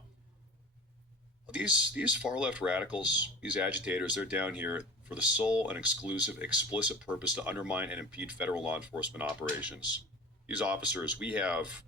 These far left radicals, these agitators, they're down here. for the sole and exclusive explicit purpose to undermine and impede federal law enforcement operations. These officers, we have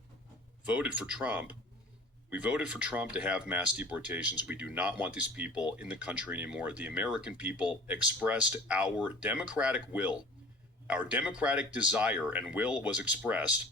voted for Trump. We voted for Trump to have mass deportations. We do not want these people in the country anymore. The American people expressed our democratic will. Our democratic desire and will was expressed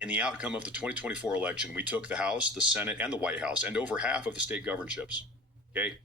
in the outcome of the 2024 election. We took the House, the Senate, and the White House, and over half of the state governorships. Okay?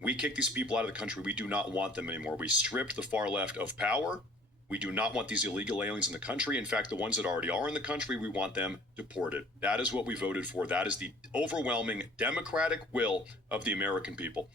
We kicked these people out of the country. We do not want them anymore. We stripped the far left of power. We do not want these illegal aliens in the country. In fact, the ones that already are in the country, we want them deported. That is what we voted for. That is the overwhelming democratic will of the American people.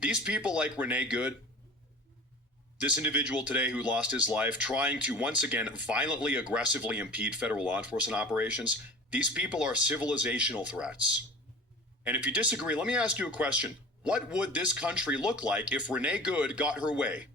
These people like Renee Good, this individual today who lost his life trying to once again violently, aggressively impede federal law enforcement operations, these people are civilizational threats. And if you disagree, let me ask you a question. What would this country look like if Renee Good got her way?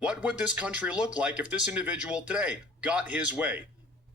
What would this country look like if this individual today got his way?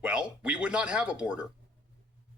Well, we would not have a border.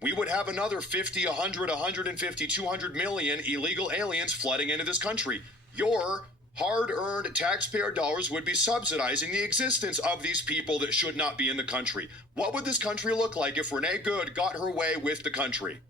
We would have another 50, 100, 150, 200 million illegal aliens flooding into this country. Your hard-earned taxpayer dollars would be subsidizing the existence of these people that should not be in the country. What would this country look like if Renee Good got her way with the country?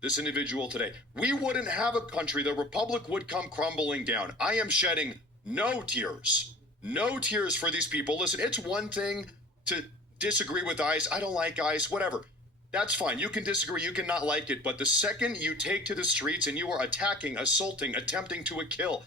This individual today. We wouldn't have a country. The republic would come crumbling down. I am shedding no tears. No tears for these people. Listen, it's one thing to disagree with ICE. I don't like ICE, whatever. That's fine. You can disagree. You can not like it. But the second you take to the streets and you are attacking, assaulting, attempting to kill,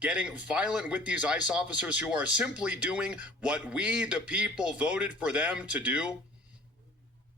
getting violent with these ICE officers who are simply doing what we, the people, voted for them to do,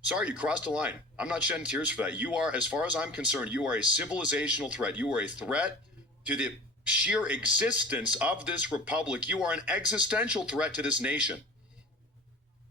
sorry, you crossed the line. I'm not shedding tears for that. You are, as far as I'm concerned, you are a civilizational threat. You are a threat to the sheer existence of this republic. You are an existential threat to this nation.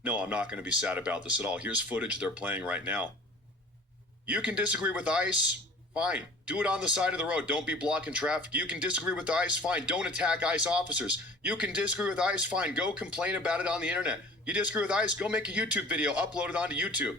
No, I'm not going to be sad about this at all. Here's footage they're playing right now. You can disagree with ICE, fine. Do it on the side of the road. Don't be blocking traffic. You can disagree with ICE, fine. Don't attack ICE officers. You can disagree with ICE, fine. Go complain about it on the internet. You disagree with ICE, go make a YouTube video, upload it onto YouTube.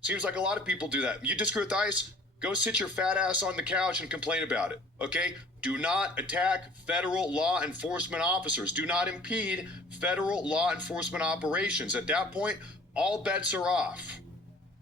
Seems like a lot of people do that. You disagree with ICE, go sit your fat ass on the couch and complain about it, okay? Do not attack federal law enforcement officers. Do not impede federal law enforcement operations. At that point, all bets are off.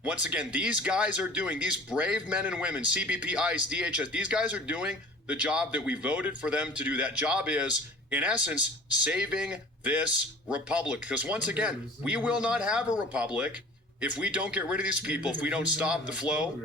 Once again, these guys are doing, these brave men and women, CBP, ICE, DHS, these guys are doing the job that we voted for them to do. That job is, in essence, saving this republic. Because once again, we will not have a republic if we don't get rid of these people, if we don't stop the flow,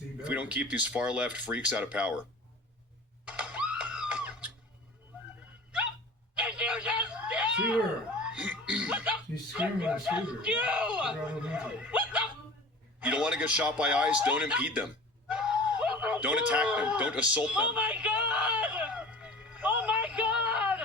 if we don't keep these far left freaks out of power. Shoot her. She's screaming at shooter. You don't want to get shot by ICE? Don't impede them. Don't attack them. Don't assault them. Oh my God! Oh my God!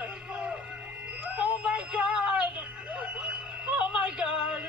Oh my God! Oh my God!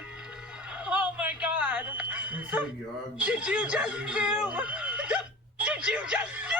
Oh my God! Did you just do? Did you just do?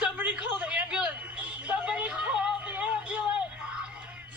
Somebody call the ambulance! Somebody call the ambulance!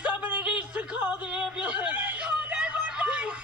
Somebody needs to call the ambulance!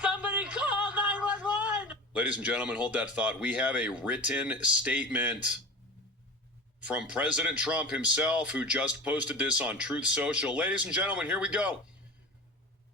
Somebody call 911! Ladies and gentlemen, hold that thought. We have a written statement from President Trump himself, who just posted this on Truth Social. Ladies and gentlemen, here we go.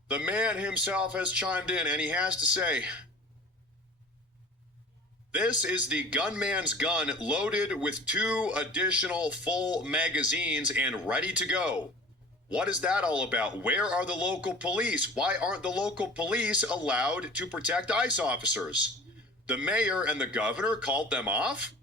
The man himself has chimed in, and he has to say, "This is the gunman's gun loaded with 2 additional full magazines and ready to go. What is that all about? Where are the local police? Why aren't the local police allowed to protect ICE officers? The mayor and the governor called them off?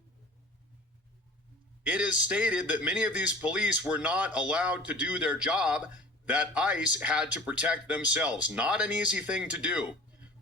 It is stated that many of these police were not allowed to do their job, that ICE had to protect themselves. Not an easy thing to do.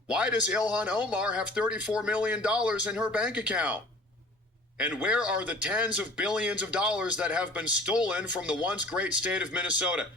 Why does Ilhan Omar have $34 million in her bank account? And where are the tens of billions of dollars that have been stolen from the once great state of Minnesota?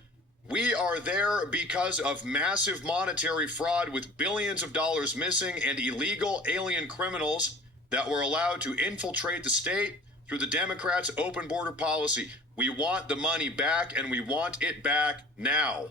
We are there because of massive monetary fraud with billions of dollars missing and illegal alien criminals that were allowed to infiltrate the state through the Democrats' open border policy. We want the money back, and we want it back now.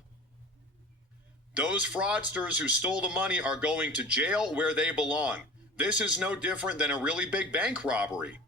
Those fraudsters who stole the money are going to jail where they belong. This is no different than a really big bank robbery.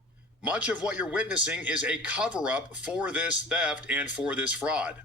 Much of what you're witnessing is a cover-up for this theft and for this fraud.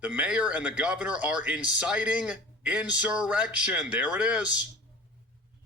The mayor and the governor are inciting insurrection. There it is.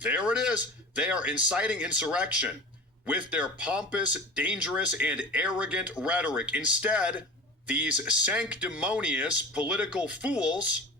There it is. They are inciting insurrection with their pompous, dangerous, and arrogant rhetoric. Instead, these sanctimonious political fools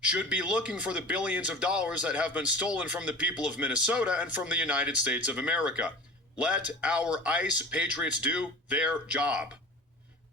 should be looking for the billions of dollars that have been stolen from the people of Minnesota and from the United States of America. Let our ICE patriots do their job.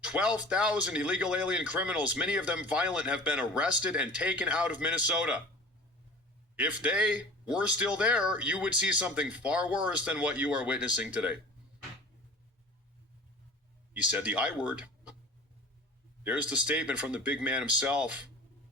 12,000 illegal alien criminals, many of them violent, have been arrested and taken out of Minnesota. If they were still there, you would see something far worse than what you are witnessing today. He said the I word. There's the statement from the big man himself,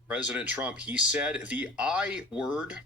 President Trump. He said the I word.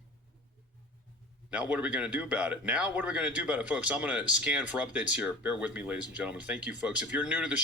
Now what are we going to do about it? Now what are we going to do about it, folks? I'm going to scan for updates here. Bear with me, ladies and gentlemen. Thank you, folks. If you're new to the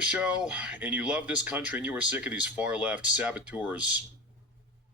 show and you love this country and you are sick of these far-left saboteurs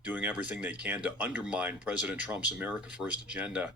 doing everything they can to undermine President Trump's America First agenda,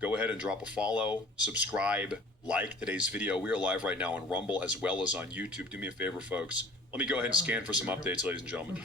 go ahead and drop a follow, subscribe, like today's video. We are live right now on Rumble as well as on YouTube. Do me a favor, folks. Let me go ahead and scan for some updates, ladies and gentlemen.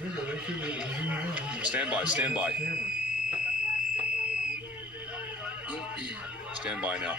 Stand by, stand by. Stand by now.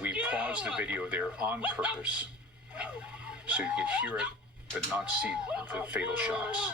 We paused the video there on purpose so you could hear it but not see the fatal shots.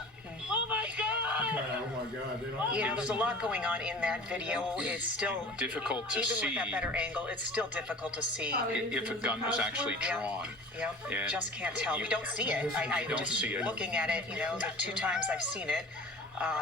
Oh my God! Oh my God! You know, there's a lot going on in that video. It's still difficult to see. Even with that better angle, it's still difficult to see if a gun was actually drawn. Yep. Just can't tell. We don't see it. I don't just see it. Looking at it, you know, the 2 times I've seen it,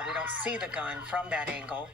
we don't see the gun from that angle.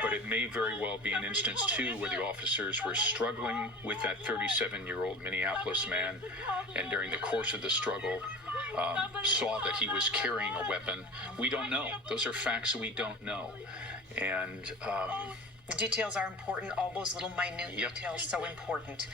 But it may very well be an instance, too, where the officers were struggling with that 37-year-old Minneapolis man, and during the course of the struggle, saw that he was carrying a weapon. We don't know. Those are facts we don't know. And the details are important. All those little minute details, so important.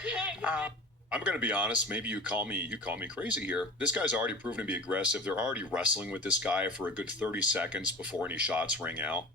I'm going to be honest. Maybe you call me crazy here. This guy's already proven to be aggressive. They're already wrestling with this guy for a good 30 seconds before any shots ring out.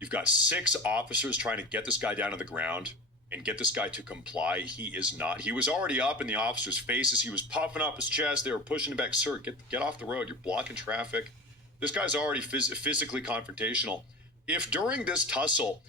You've got 6 officers trying to get this guy down to the ground and get this guy to comply. He is not. He was already up in the officers' faces. He was puffing up his chest. They were pushing him back. Sir, get off the road. You're blocking traffic. This guy's already physically confrontational. If during this tussle,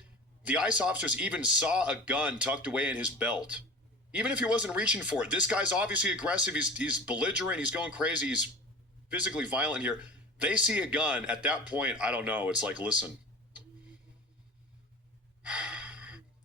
the ICE officers even saw a gun tucked away in his belt, even if he wasn't reaching for it, this guy's obviously aggressive. He's belligerent. He's going crazy. He's physically violent here. They see a gun. At that point, I don't know. It's like, listen,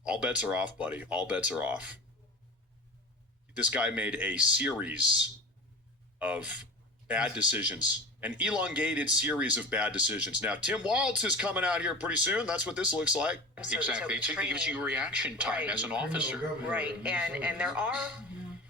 all bets are off, buddy. All bets are off. This guy made a series of bad decisions, an elongated series of bad decisions. Now, Tim Waltz is coming out here pretty soon. That's what this looks like. Exactly. It gives you reaction time as an officer. Right. And there are,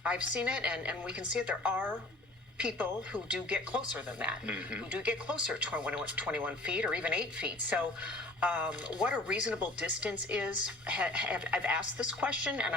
I've seen it, and we can see it, there are people who do get closer than that, who do get closer, 21 feet or even 8 feet. So what a reasonable distance is, I've asked this question, and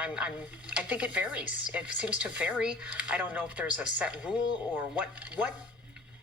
I think it varies. It seems to vary. I don't know if there's a set rule or what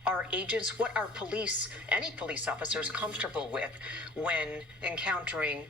are agents, what are police, any police officers comfortable with when encountering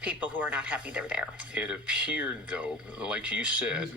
people who are not happy they're there. It appeared, though, like you said,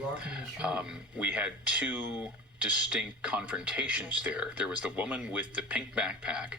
we had 2 distinct confrontations there. There was the woman with the pink backpack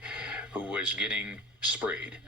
who was getting sprayed,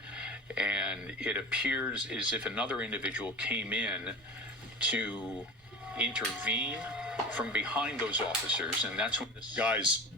and it appears as if another individual came in to intervene from behind those officers, and that's when this guys,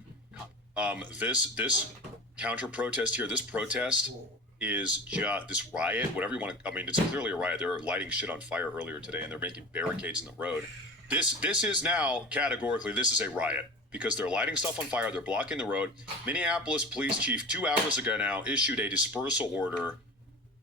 this counter protest here, this protest is just this riot, whatever you want to, I mean, it's clearly a riot. They were lighting shit on fire earlier today, and they're making barricades in the road. This is now categorically, this is a riot because they're lighting stuff on fire. They're blocking the road. Minneapolis police chief 2 hours ago now issued a dispersal order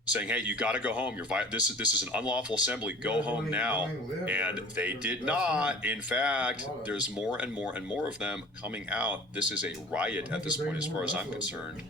saying, hey, you got to go home. This is an unlawful assembly. Go home now. And they did not. In fact, there's more and more and more of them coming out. This is a riot at this point, as far as I'm concerned.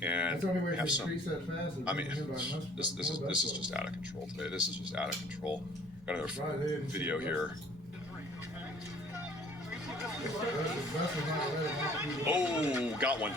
And we have some, I mean, this is just out of control today. This is just out of control. Got another video here. Oh, got one.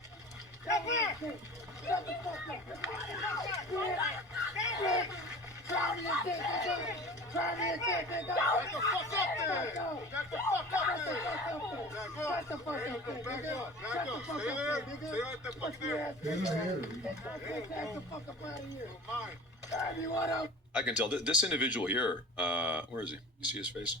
I can tell this individual here, where is he? You see his face?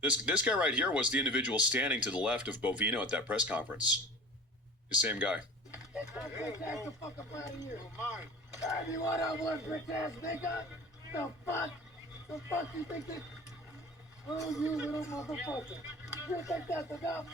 This guy right here was the individual standing to the left of Bovino at that press conference. The same guy. Get the fuck up out of here. You want to work, bitch ass nigga? The fuck? The fuck you think this? Oh, you little motherfucker. You think that's enough?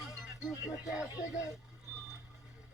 You bitch ass nigga?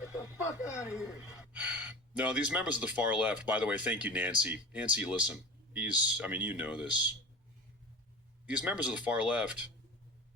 Get the fuck out of here. No, these members of the far left, by the way, thank you, Nancy. Nancy, listen. I mean, you know this. These members of the far left,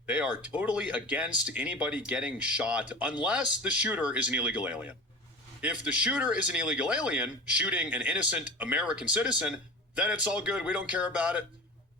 they are totally against anybody getting shot unless the shooter is an illegal alien. If the shooter is an illegal alien shooting an innocent American citizen, then it's all good. We don't care about it.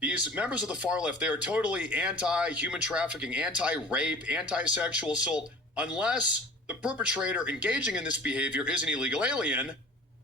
These members of the far left, they are totally anti-human trafficking, anti-rape, anti-sexual assault. Unless the perpetrator engaging in this behavior is an illegal alien,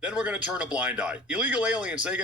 then we're going to turn a blind eye. Illegal aliens, they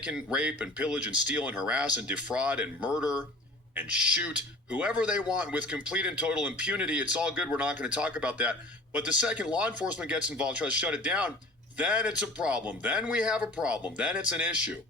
can rape and pillage and steal and harass and defraud and murder and shoot whoever they want with complete and total impunity. It's all good. We're not going to talk about that. But the second law enforcement gets involved, tries to shut it down, then it's a problem. Then we have a problem. Then it's an issue.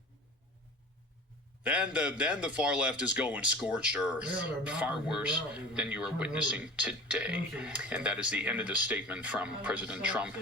Then the far left is going scorched earth. Far worse than you are witnessing today. And that is the end of the statement from President Trump,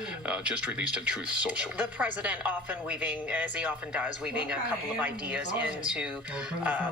just released on Truth Social. The president often weaving, as he often does, weaving a couple of ideas into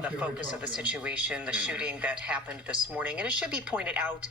the focus of the situation, the shooting that happened this morning. And it should be pointed out,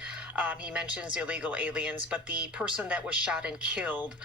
he mentions illegal aliens, but the person that was shot and killed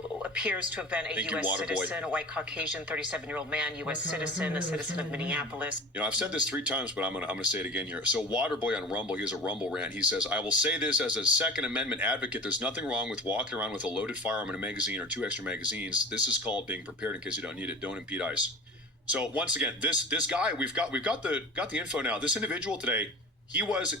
appears to have been a U.S. citizen, a white Caucasian 37-year-old man, U.S. citizen, a citizen of Minneapolis. You know, I've said this 3 times, but I'm gonna say it again here. So Waterboy on Rumble, he has a Rumble rant. He says, I will say this as a Second Amendment advocate. There's nothing wrong with walking around with a loaded firearm in a magazine or 2 extra magazines. This is called being prepared in case you don't need it. Don't impede ICE. So once again, this guy, we've got the info now. This individual today, he was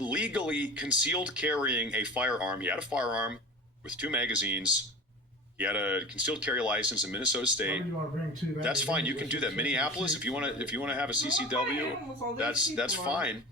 legally concealed carrying a firearm. He had a firearm with 2 magazines. He had a concealed carry license in Minnesota State. That's fine. You can do that. Minneapolis, if you want to have a CCW, that's fine.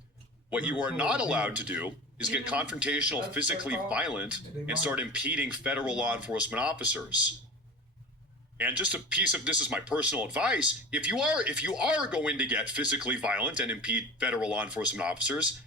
What you are not allowed to do is get confrontational, physically violent, and start impeding federal law enforcement officers. And just a piece of this is my personal advice: if you are going to get physically violent and impede federal law enforcement officers,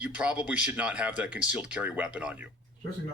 you probably should not have that concealed carry weapon on you.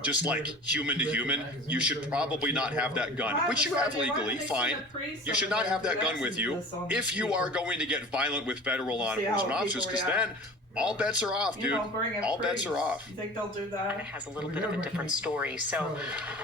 Just like human to human, you should probably not have that gun, which you have legally, fine. You should not have that gun with you if you are going to get violent with federal law enforcement officers, because then all bets are off, dude. All bets are off. You think they'll do that? It has a little bit of a different story, so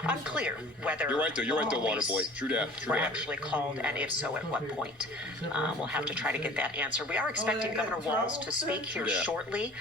unclear whether You're right, though. You're right, though, Waterboy. True that. were actually called, and if so, at what point. We'll have to try to get that answer. We are expecting Governor Walz to speak here shortly.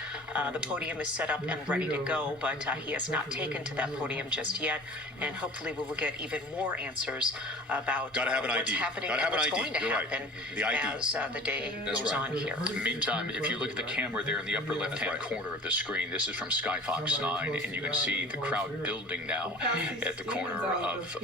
The podium is set up and ready to go, but he has not taken to that podium just yet, and hopefully we will get even more answers about what's happening and what's going to happen as the day goes on here. In the meantime, if you look at the camera there in the upper left-hand corner of the screen, this is from Skyfox 9, and you can see the crowd building now at the corner of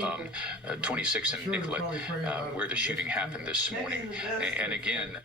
26 and Nicollet, where the shooting happened this morning. And again,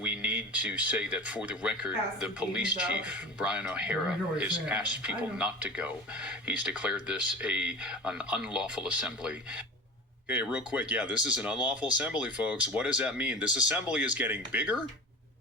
we need to say that for the record, the police chief, Brian O'Hara, has asked people not to go. He's declared this an unlawful assembly. Okay, real quick. Yeah, this is an unlawful assembly, folks. What does that mean? This assembly is getting bigger,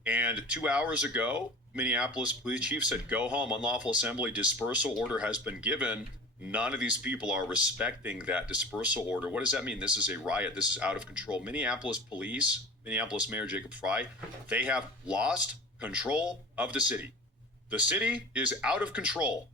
and 2 hours ago, Minneapolis police chief said, go home, unlawful assembly, dispersal order has been given. None of these people are respecting that dispersal order. What does that mean? This is a riot. This is out of control. Minneapolis police, Minneapolis Mayor Jacob Frey, they have lost control of the city. The city is out of control.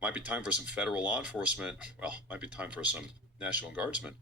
Might be time for some federal law enforcement. Well, might be time for some National Guardsmen.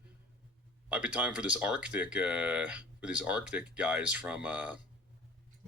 Might be time for this Arctic, for these Arctic guys from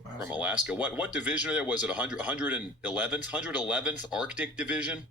From Alaska. What division are there? Was it 111th Arctic Division?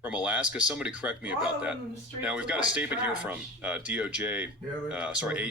From Alaska. Somebody correct me about that. Now we've got a statement here from DOJ,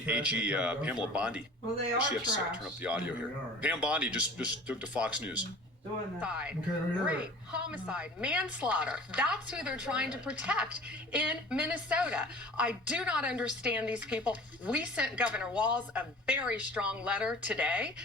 AG Pamela Bondi. Well, they She are has to trash. turn up the audio here. Pam Bondi just took to Fox News. Rape, homicide, manslaughter. That's who they're trying to protect in Minnesota. I do not understand these people. We sent Governor Walz a very strong letter today.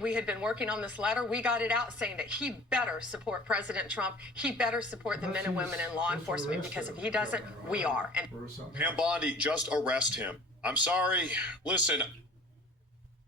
We had been working on this letter. We got it out saying that he better support President Trump. He better support the men and women in law enforcement, because if he doesn't, we are. And Pam Bondi, just arrest him. I'm sorry. Listen,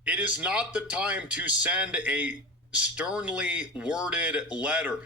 it is not the time to send a sternly worded letter.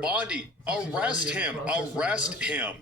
Bondi, arrest him. Arrest him.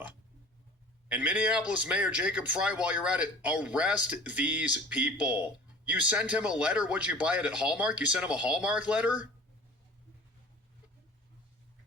And Minneapolis Mayor Jacob Frey, while you're at it, arrest these people. You sent him a letter. What'd you buy it at Hallmark? You sent him a Hallmark letter?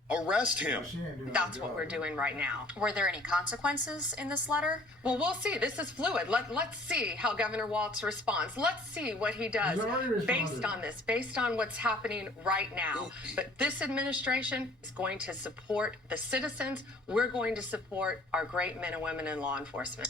Arrest him. that's what we're doing right now. Were there any consequences in this letter? Well, we'll see. This is fluid. Let's see how Governor Walz responds. Let's see what he does based on this, based on what's happening right now. But this administration is going to support the citizens. We're going to support our great men and women in law enforcement.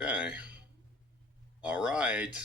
Okay. All right.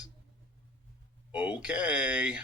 Okay.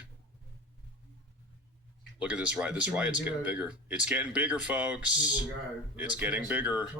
Look at this riot. This riot's getting bigger. It's getting bigger, folks. It's getting bigger.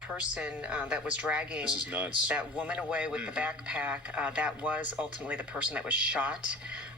Person that was dragging This is nuts. that woman away with the backpack, that was ultimately the person that was shot.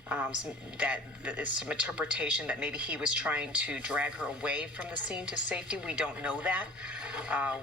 That is some interpretation that maybe he was trying to drag her away from the scene to safety. We don't know that.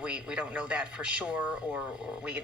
We don't know that for sure, or we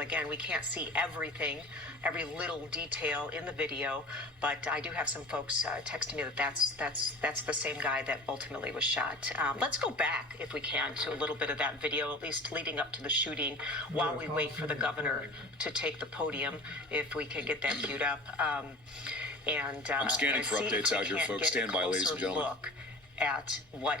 can't see everything, every little detail in the video. But I do have some folks texting me that that's the same guy that ultimately was shot. Let's go back, if we can, to a little bit of that video, at least leading up to the shooting, while we wait for the governor to take the podium, if we can get that queued up. I'm scanning for updates out here, folks. Stand by, ladies and gentlemen. Look at what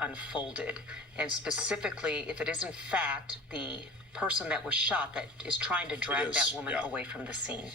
unfolded, and specifically, if it is in fact the person that was shot that is trying to drag that woman away from the scene.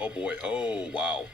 Oh boy. Oh wow.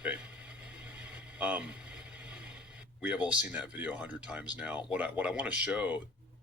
Okay. We have all seen that video 100 times now. What I want to show,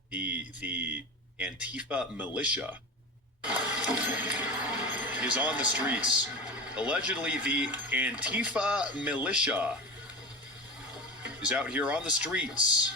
the Antifa militia is on the streets. Allegedly, the Antifa militia is out here on the streets.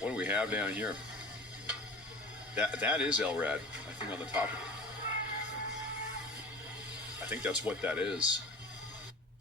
What do we have down here? That is LRAD, I think, on the top. I think that's what that is.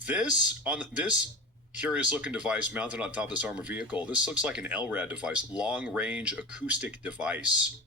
This curious looking device mounted on top of this armored vehicle, this looks like an LRAD device, long range acoustic device,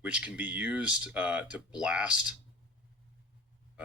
which can be used to blast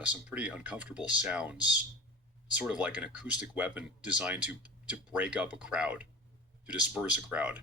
some pretty uncomfortable sounds, sort of like an acoustic weapon designed to break up a crowd, to disperse a crowd.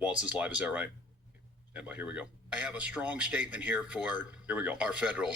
Waltz is live, is that right? Stand by, here we go. I have a strong statement here for our federal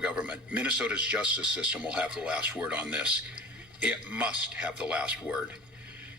government. Minnesota's justice system will have the last word on this. It must have the last word.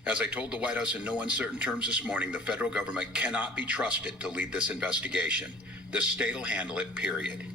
As I told the White House in no uncertain terms this morning, the federal government cannot be trusted to lead this investigation. The state will handle it, period.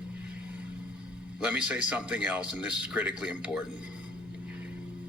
Let me say something else, and this is critically important.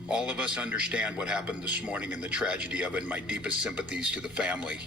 All of us understand what happened this morning and the tragedy of it, and my deepest sympathies to the family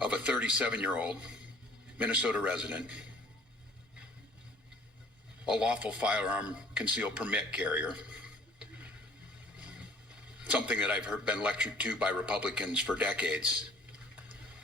of a 37-year-old Minnesota resident, a lawful firearm concealed permit carrier, something that I've been lectured to by Republicans for decades,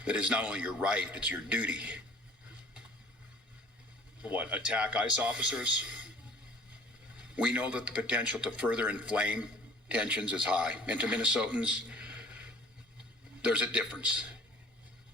that is not only your right, it's your duty. What, attack ICE officers? We know that the potential to further inflame tensions is high, and to Minnesotans, there's a difference.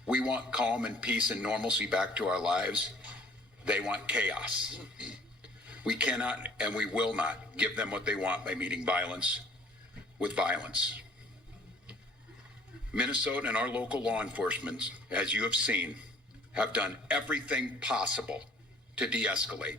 We want calm and peace and normalcy back to our lives. They want chaos. We cannot and we will not give them what they want by meeting violence with violence. Minnesota and our local law enforcement, as you have seen, have done everything possible to de-escalate.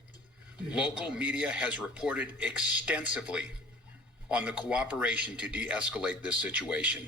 Local media has reported extensively on the cooperation to de-escalate this situation.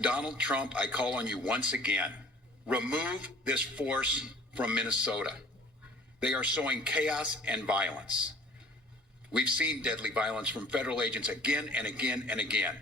Donald Trump, I call on you once again. Remove this force from Minnesota. They are sowing chaos and violence. We've seen deadly violence from federal agents again and again and again.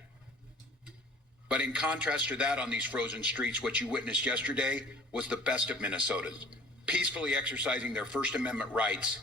But in contrast to that, on these frozen streets, what you witnessed yesterday was the best of Minnesotans, peacefully exercising their First Amendment rights.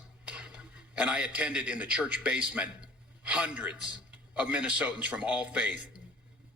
And I attended in the church basement hundreds of Minnesotans from all faiths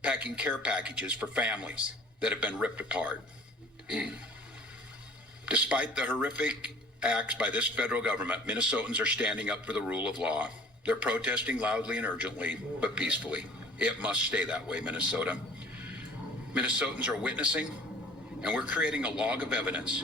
packing care packages for families that have been ripped apart. Despite the horrific acts by this federal government, Minnesotans are standing up for the rule of law. They're protesting loudly and urgently, but peacefully. It must stay that way, Minnesota. Minnesotans are witnessing, and we're creating a log of evidence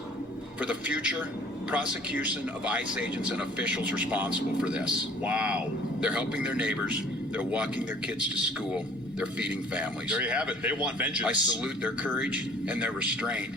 for the future prosecution of ICE agents and officials responsible for this. Wow. They're helping their neighbors. They're walking their kids to school. They're feeding families. There you have it. They want vengeance. I salute their courage and their restraint.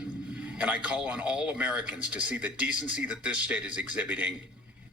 And I call on all Americans to see the decency that this state is exhibiting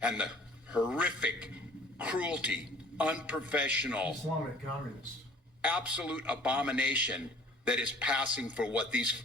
and the horrific cruelty, unprofessional, Islamic communists, absolute abomination that is passing for what these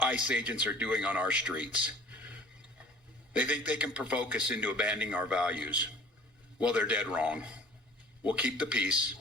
ICE agents are doing on our streets. They think they can provoke us into abandoning our values. Well, they're dead wrong. We'll keep the peace,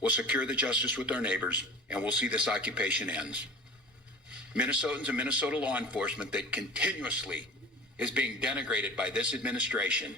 we'll secure the justice with our neighbors, and we'll see this occupation ends. Minnesotans and Minnesota law enforcement that continuously is being denigrated by this administration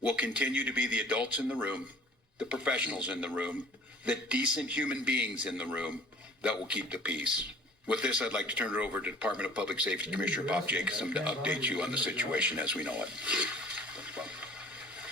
will continue to be the adults in the room, the professionals in the room, the decent human beings in the room that will keep the peace. With this, I'd like to turn it over to Department of Public Safety Commissioner Bob Jacobson to update you on the situation as we know it.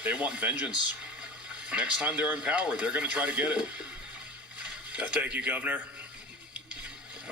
They want vengeance. Next time they're in power, they're going to try to get it. Thank you, Governor.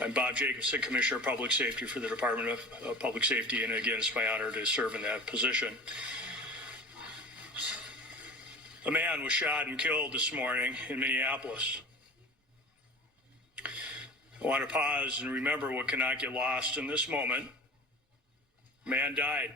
I'm Bob Jacobson, Commissioner of Public Safety for the Department of Public Safety, and again, it's my honor to serve in that position. A man was shot and killed this morning in Minneapolis. I want to pause and remember what cannot get lost in this moment. A man died.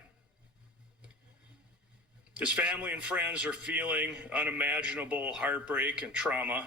His family and friends are feeling unimaginable heartbreak and trauma.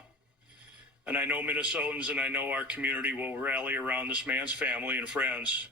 And I know Minnesotans and I know our community will rally around this man's family and friends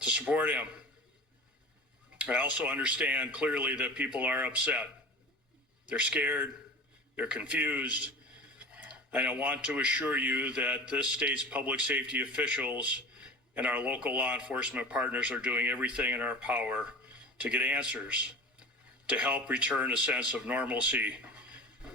to support him. I also understand clearly that people are upset. They're scared, they're confused, and I want to assure you that this state's public safety officials and our local law enforcement partners are doing everything in our power to get answers, to help return a sense of normalcy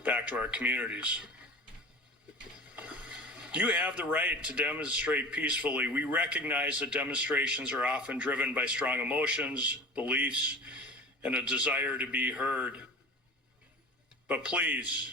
back to our communities. You have the right to demonstrate peacefully. We recognize that demonstrations are often driven by strong emotions, beliefs, and a desire to be heard. But please,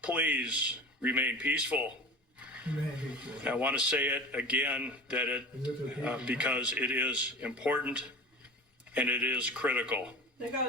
please remain peaceful. I want to say it again, that because it is important and it is critical.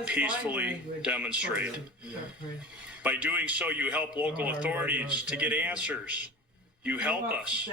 Peacefully demonstrate. By doing so, you help local authorities to get answers. You help us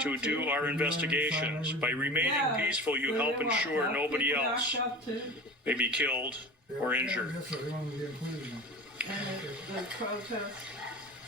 to do our investigations. By remaining peaceful, you help ensure nobody else may be killed or injured.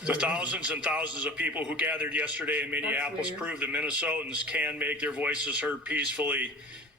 The thousands and thousands of people who gathered yesterday in Minneapolis prove that Minnesotans can make their voices heard peacefully,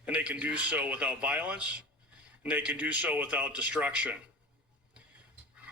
and they can do so without violence, and they can do so without destruction.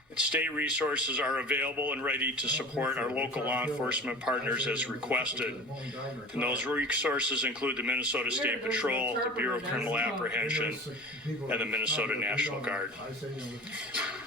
And state resources are available and ready to support our local law enforcement partners as requested. And those resources include the Minnesota State Patrol, the Bureau of Criminal Apprehension, and the Minnesota National Guard.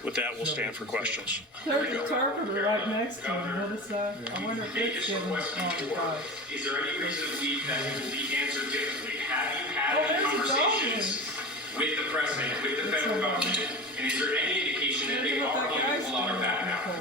With that, we'll stand for questions. There's an interpreter right next to him. What is that? I wonder if it's giving us advice. Is there any reason to believe that it will be answered differently? Have you had any conversations with the president, with the federal government, and is there any indication that they are going to pull out or back out?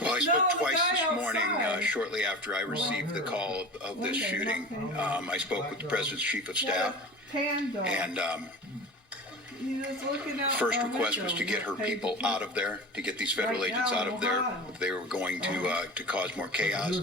Well, I spoke twice this morning, shortly after I received the call of this shooting. I spoke with the President's Chief of Staff, and first request was to get her people out of there, to get these federal agents out of there if they were going to cause more chaos.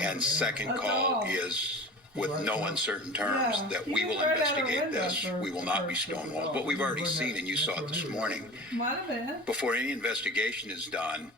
And second call is with no uncertain terms that we will investigate this. We will not be stonewalled. What we've already seen, and you saw it this morning, Might have been. before any investigation is done,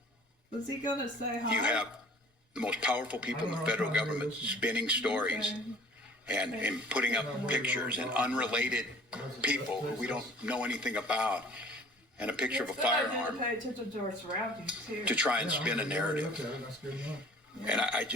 Was he gonna say hi? you have the most powerful people in the federal government spinning stories and putting up pictures and unrelated people who we don't know anything about, and a picture of a firearm Pay attention to our surroundings too. to try and spin a narrative. And I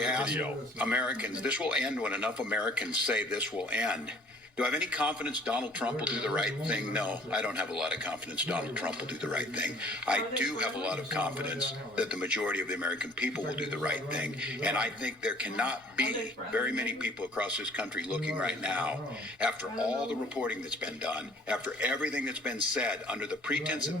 ask Americans, this will end when enough Americans say this will end. Do I have any confidence Donald Trump will do the right thing? No, I don't have a lot of confidence Donald Trump will do the right thing. I do have a lot of confidence that the majority of the American people will do the right thing. And I think there cannot be very many people across this country looking right now, after all the reporting that's been done, after everything that's been said under the pretense that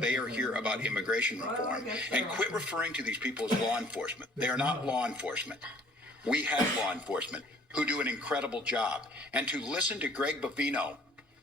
they are here about immigration reform, and quit referring to these people as law enforcement. They are not law enforcement. We have law enforcement who do an incredible job. And to listen to Greg Bovino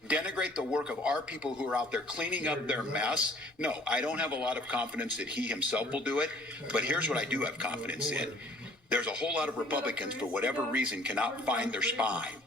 denigrate the work of our people who are out there cleaning up their mess, no, I don't have a lot of confidence that he himself will do it. But here's what I do have confidence in. There's a whole lot of Republicans, for whatever reason, cannot find their spine.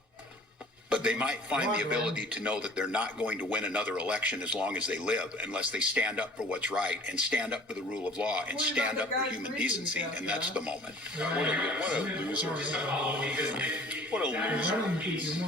But they might find the ability to know that they're not going to win another election as long as they live, unless they stand up for what's right and stand up for the rule of law and stand up for human decency, and that's the moment. What a loser. What a loser. What are the people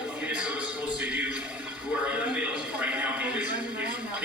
of Minnesota supposed to do who are in the middle right now? Because if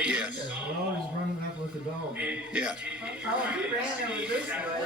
Yes. Yeah.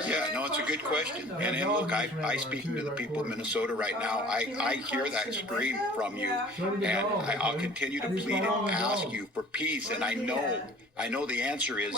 Yeah, no, it's a good question. And look, I speaking to the people of Minnesota right now, I hear that scream from you, and I'll continue to plead and ask you for peace. And I know the answer is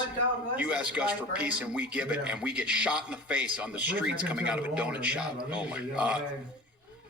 you ask us for peace and we give it, and we get shot in the face on the streets coming out of a donut shop. Oh my God.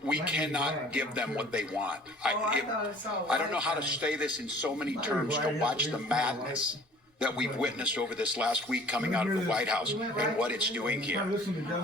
We cannot give them what they want. I don't know how to say this in so many terms to watch the madness that we've witnessed over this last week coming out of the White House and what it's doing here.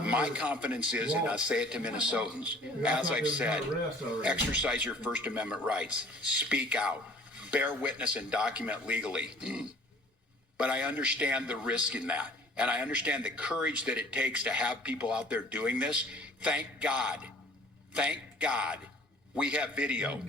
My confidence is, and I say it to Minnesotans, as I've said, exercise your First Amendment rights, speak out, bear witness and document legally. But I understand the risk in that, and I understand the courage that it takes to have people out there doing this. Thank God we have video,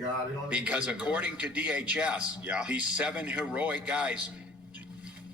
because according to DHS, these 7 heroic guys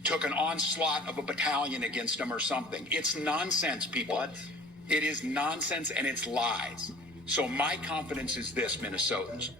took an onslaught of a battalion against them or something. It's nonsense, people. What? It is nonsense, and it's lies. So my confidence is this, Minnesotans.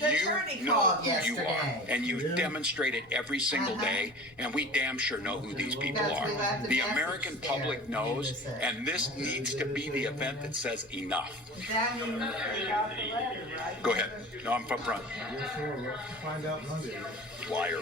You know who you are, and you demonstrate it every single day, and we damn sure know who these people are. The American public knows, and this needs to be the event that says enough. Go ahead. No, I'm up front. Find out Monday. Liar.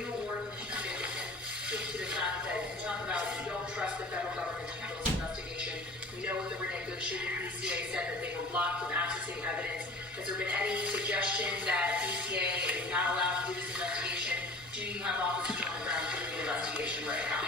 To the fact that you talk about you don't trust the federal government to handle this investigation. We know with the Renee Good shooting, BCA said that they were blocked from accessing evidence. Has there been any suggestion that BCA is not allowed to do this investigation? Do you have officers on the ground doing the investigation right now?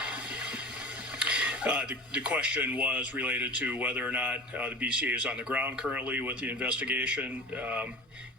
The question was related to whether or not the BCA is on the ground currently with the investigation,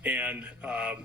and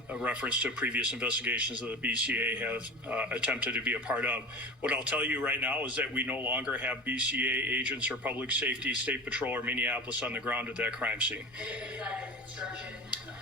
a reference to previous investigations that the BCA has attempted to be a part of. What I'll tell you right now is that we no longer have BCA agents or public safety, state patrol, or Minneapolis on the ground at that crime scene. Is that an instruction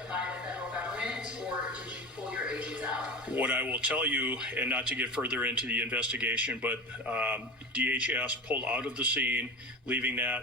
by the federal government, or did you pull your agents out? What I will tell you, and not to get further into the investigation, but DHS pulled out of the scene, leaving that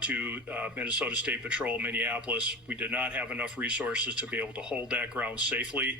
to Minnesota State Patrol, Minneapolis. We did not have enough resources to be able to hold that ground safely,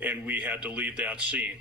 and we had to leave that scene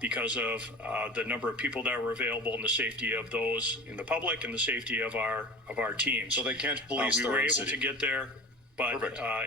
because of the number of people that were available and the safety of those in the public and the safety of our team. So they can't police we their were own able city. to get there. But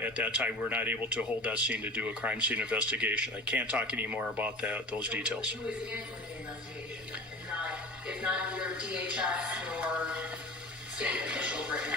at that time, we were not able to hold that scene to do a crime scene investigation. I can't talk any more about those details. Who is handling the investigation? If not either DHS nor state officials right now.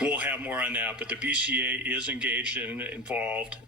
We'll have more on that, but the BCA is engaged and involved,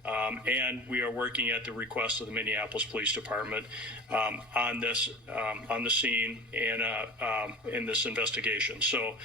and we are working at the request of the Minneapolis Police Department on this, on the scene and in this investigation. So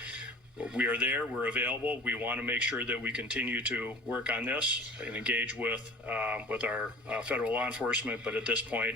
we are there, we're available. We want to make sure that we continue to work on this and engage with our federal law enforcement. But at this point,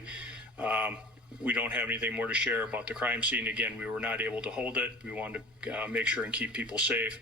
we don't have anything more to share about the crime scene. Again, we were not able to hold it. We wanted to make sure and keep people safe.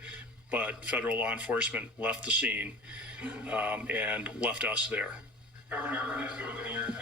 but federal law enforcement left the scene and left us there. Governor Ernesto, within your time,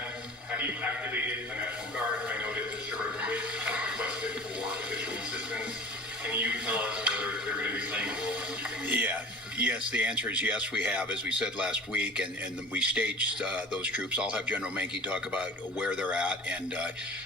have you activated the National Guard? I noted that Sheriff Witt has requested for additional assistance. Can you tell us whether they're going to be playing a role in keeping? Yeah. Yes, the answer is yes, we have, as we said last week, and we staged those troops. I'll have General Menke talk about where they're at, and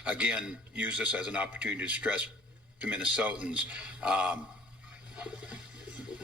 again, use this as an opportunity to stress to Minnesotans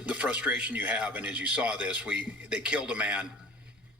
the frustration you have. And as you saw this, they killed a man,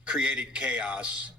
created chaos,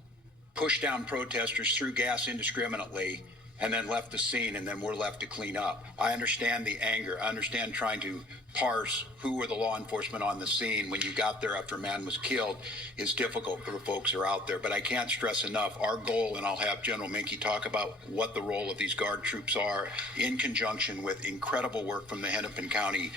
pushed down protesters, threw gas indiscriminately, and then left the scene, and then we're left to clean up. I understand the anger. I understand trying to parse who were the law enforcement on the scene when you got there after a man was killed is difficult for the folks who are out there. But I can't stress enough, our goal, and I'll have General Menke talk about what the role of these Guard troops are in conjunction with incredible work from the Hennepin County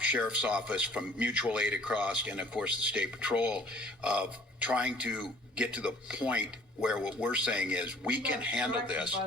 Sheriff's Office, from mutual aid across, and of course the State Patrol, of trying to get to the point where what we're saying is we can handle this,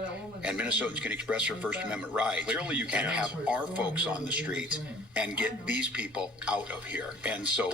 and Minnesotans can express their First Amendment rights. Clearly you can. And have our folks on the streets and get these people out of here. And so,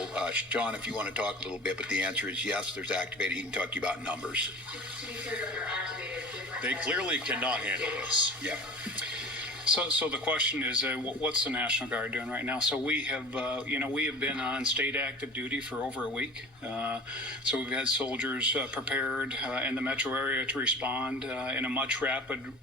John, if you want to talk a little bit, but the answer is yes, there's activated. He can talk to you about numbers. To be clear, Governor, activated. They clearly cannot handle this. Yeah. So the question is, what's the National Guard doing right now? So we have, we have been on state active duty for over a week. So we've had soldiers prepared in the metro area to respond in a much rapid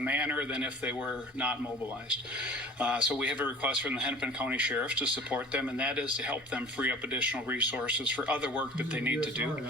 manner than if they were not mobilized. So we have a request from the Hennepin County Sheriff to support them, and that is to help them free up additional resources for other work that they need to do.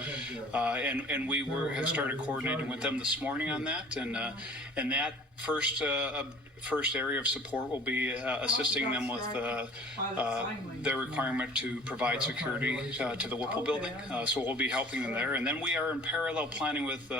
And we have started coordinating with them this morning on that, and that first area of support will be assisting them with their requirement to provide security to the Whipple building. So we'll be helping them there. And then we are in parallel planning with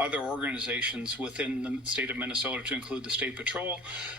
other organizations within the state of Minnesota, to include the State Patrol,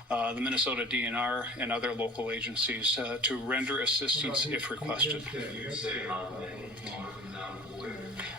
the Minnesota DNR, and other local agencies to render assistance if requested.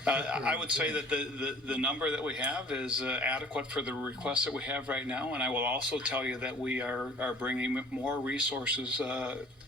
I would say that the number that we have is adequate for the requests that we have right now, and I will also tell you that we are bringing more resources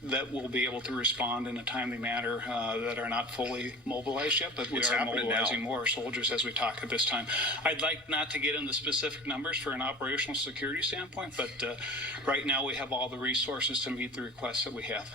that will be able to respond in a timely manner that are not fully mobilized yet, but we are mobilizing more soldiers as we talk at this time. I'd like not to get into specific numbers for an operational security standpoint, but right now we have all the resources to meet the requests that we have.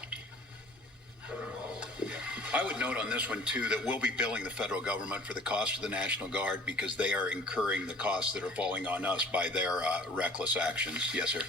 I would note on this one, too, that we'll be billing the federal government for the cost of the National Guard because they are incurring the costs that are falling on us by their reckless actions. Yes, sir.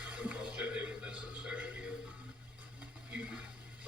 You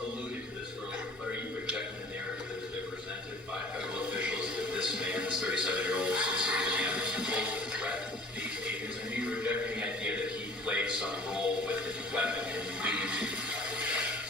alluded to this earlier, but are you projecting the narrative that has been presented by federal officials that this man, this 37-year-old civilian, told to threaten these agents? And are you rejecting the idea that he played some role with his weapon and lead?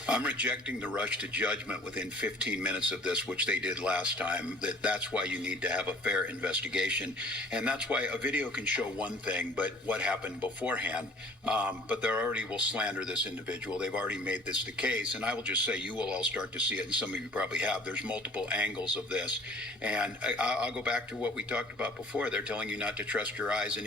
I'm rejecting the rush to judgment within 15 minutes of this, which they did last time. That's why you need to have a fair investigation. And that's why a video can show one thing, but what happened beforehand. But they already will slander this individual. They've already made this the case. And I will just say you will all start to see it, and some of you probably have. There's multiple angles of this. And I'll go back to what we talked about before. They're telling you not to trust your eyes and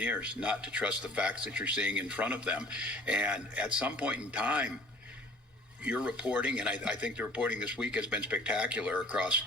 ears, not to trust the facts that you're seeing in front of them. And at some point in time, you're reporting, and I think the reporting this week has been spectacular across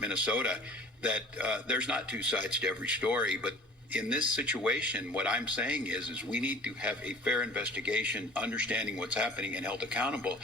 Minnesota, that there's not two sides to every story. But in this situation, what I'm saying is we need to have a fair investigation, understanding what's happening, and held accountable.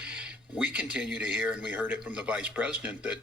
We continue to hear, and we heard it from the vice president, that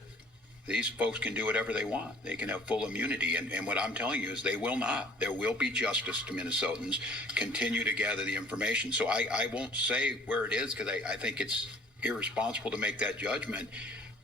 these folks can do whatever they want. They can have full immunity. And what I'm telling you is they will not. There will be justice to Minnesotans. Continue to gather the information. So I won't say where it is because I think it's irresponsible to make that judgment.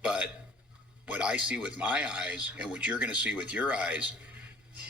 But what I see with my eyes and what you're going to see with your eyes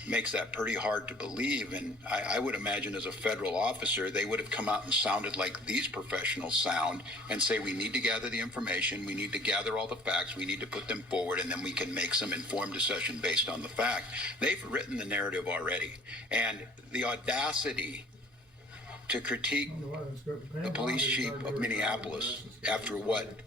makes that pretty hard to believe. And I would imagine as a federal officer, they would have come out and sounded like these professionals sound and say, we need to gather the information, we need to gather all the facts, we need to put them forward, and then we can make some informed decision based on the fact. They've written the narrative already. And the audacity to critique the police chief of Minneapolis after what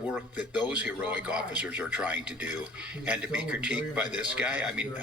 work that those heroic officers are trying to do, and to be critiqued by this guy, I mean,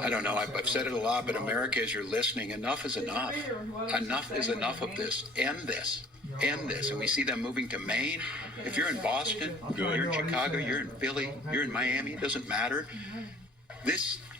I don't know, I've said it a lot, but America, as you're listening, enough is enough. Enough is enough of this. End this. end this, and we see them moving to Maine. If you're in Boston, you're in Chicago, you're in Philly, you're in Miami, it doesn't matter.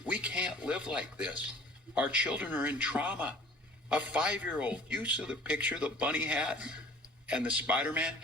We can't live like this. Our children are in trauma. A 5-year-old, you saw the picture, the bunny hat and the Spider-Man.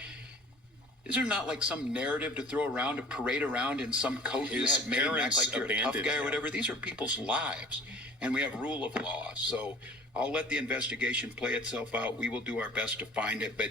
Is there not like some narrative to throw around, to parade around in some coat you had made and act like you're a tough guy or whatever? These are people's lives, and we have rule of law. So I'll let the investigation play itself out. We will do our best to find it, but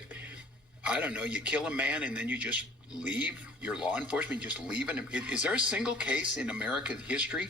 I don't know, you kill a man and then you just leave, your law enforcement just leave him. Is there a single case in American history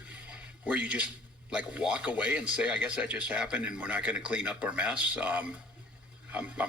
where you just like walk away and say, I guess that just happened and we're not going to clean up our mess? I'm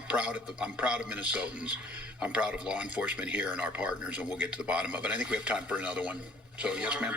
proud of Minnesotans. I'm proud of law enforcement here and our partners, and we'll get to the bottom of it. I think we have time for another one. So, yes, ma'am.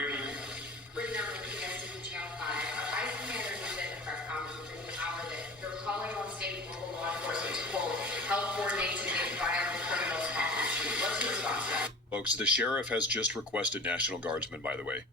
Folks, the sheriff has just requested National Guardsmen, by the way.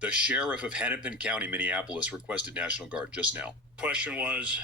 The sheriff of Hennepin County, Minneapolis, requested National Guard just now. Question was,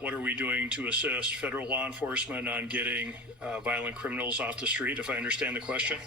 what are we doing to assist federal law enforcement on getting violent criminals off the street, if I understand the question?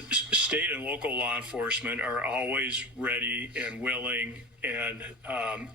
State and local law enforcement are always ready and willing and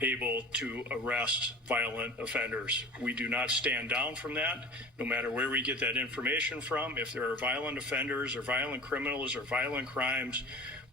able to arrest violent offenders. We do not stand down from that, no matter where we get that information from. If there are violent offenders or violent criminals or violent crimes,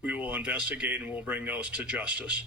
we will investigate and we'll bring those to justice.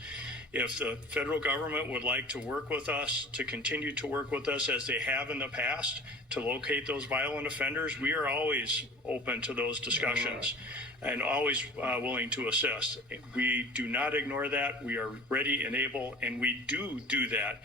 If the federal government would like to work with us, to continue to work with us as they have in the past, to locate those violent offenders, we are always open to those discussions and always willing to assist. We do not ignore that. We are ready and able, and we do that.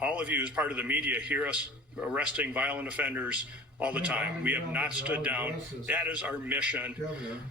All of you as part of the media hear us arresting violent offenders all the time. We have not stood down. That is our mission.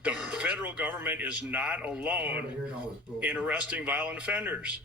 The federal government is not alone in arresting violent offenders.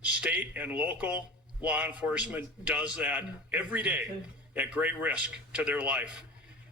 State and local law enforcement does that every day at great risk to their life,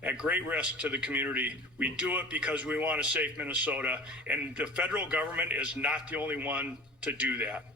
at great risk to the community. We do it because we want a safe Minnesota, and the federal government is not the only one to do that.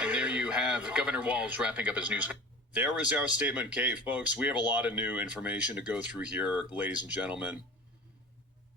And there you have Governor Walz wrapping up his news. There is our statement, Kate. Folks, we have a lot of new information to go through here, ladies and gentlemen.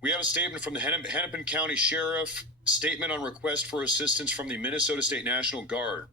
We have a statement from the Hennepin County Sheriff, statement on request for assistance from the Minnesota State National Guard.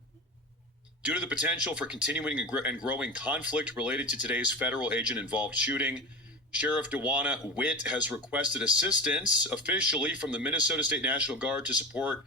Due to the potential for continuing and growing conflict related to today's federal agent-involved shooting, Sheriff Dewana Witt has requested assistance officially from the Minnesota State National Guard to support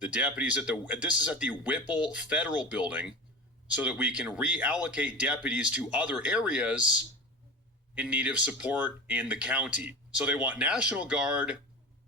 the deputies at this is at the Whipple Federal Building, so that we can reallocate deputies to other areas in need of support in the county. So they want National Guard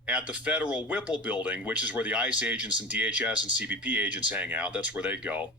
at the Federal Whipple Building, which is where the ICE agents and DHS and CBP agents hang out. That's where they go.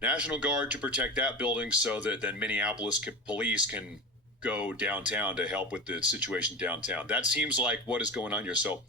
National Guard to protect that building so that then Minneapolis police can go downtown to help with the situation downtown. That seems like what is going on here. So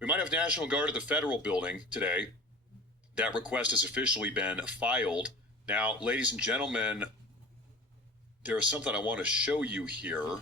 we might have National Guard at the Federal Building today. That request has officially been filed. Now, ladies and gentlemen, there is something I want to show you here.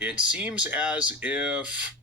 It seems as if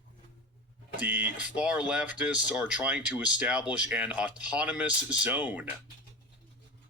the far leftists are trying to establish an autonomous zone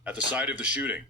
at the site of the shooting.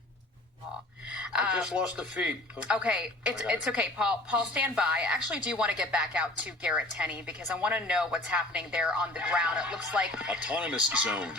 I just lost a feed. Okay, it's okay, Paul. Paul, stand by. I actually do want to get back out to Garrett Tenney because I want to know what's happening there on the ground. It looks like autonomous zone.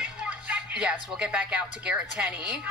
Yes, we'll get back out to Garrett Tenney.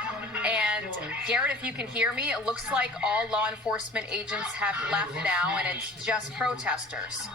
And Garrett, if you can hear me, it looks like all law enforcement agents have left now, and it's just protesters.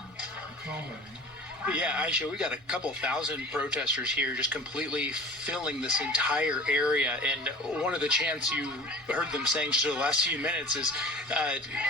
Yeah, Aisha, we got a couple thousand protesters here just completely filling this entire area. And one of the chants you heard them saying just over the last few minutes is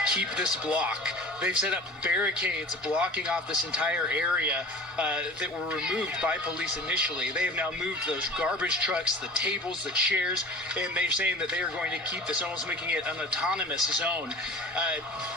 keep this block They've set up barricades blocking off this entire area that were removed by police initially. They have now moved those garbage trucks, the tables, the chairs, and they're saying that they are going to keep this, almost making it an autonomous zone.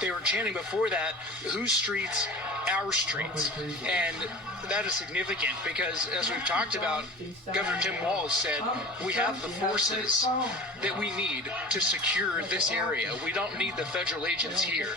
They were chanting before that, whose streets? Our streets. And that is significant because, as we've talked about, Governor Tim Walz said, we have the forces that we need to secure this area. We don't need the federal agents here.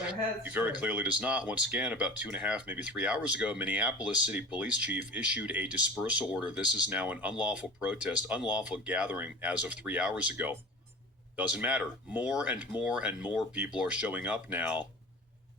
He very clearly does not. Once again, about 2.5, maybe 3 hours ago, Minneapolis City Police Chief issued a dispersal order. This is now an unlawful protest, unlawful gathering as of 3 hours ago. Doesn't matter. More and more and more people are showing up now.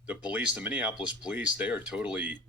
The police, the Minneapolis police, they are totally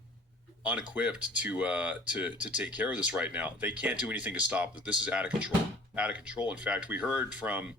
unequipped to take care of this right now. They can't do anything to stop it. This is out of control. Out of control. In fact, we heard from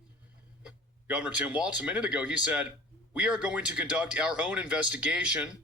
Governor Tim Walz a minute ago. He said, we are going to conduct our own investigation.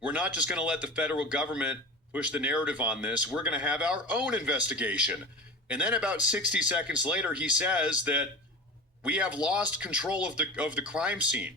We're not just going to let the federal government push the narrative on this. We're going to have our own investigation. And then about 60 seconds later, he says that we have lost control of the crime scene.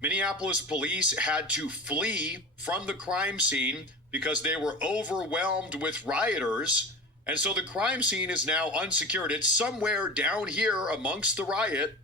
Minneapolis police had to flee from the crime scene because they were overwhelmed with rioters. And so the crime scene is now unsecured. It's somewhere down here amongst the riot.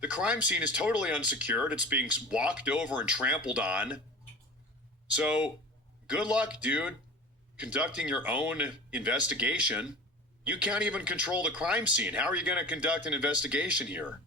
The crime scene is totally unsecured. It's being walked over and trampled on. So good luck, dude, conducting your own investigation. You can't even control the crime scene. How are you going to conduct an investigation here?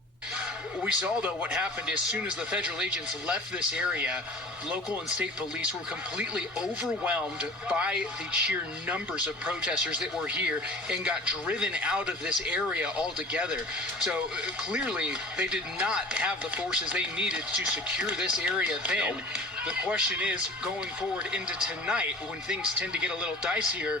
We saw, though, what happened as soon as the federal agents left this area. Local and state police were completely overwhelmed by the sheer numbers of protesters that were here and got driven out of this area altogether. So clearly, they did not have the forces they needed to secure this area then. Nope. The question is, going forward into tonight, when things tend to get a little dicier,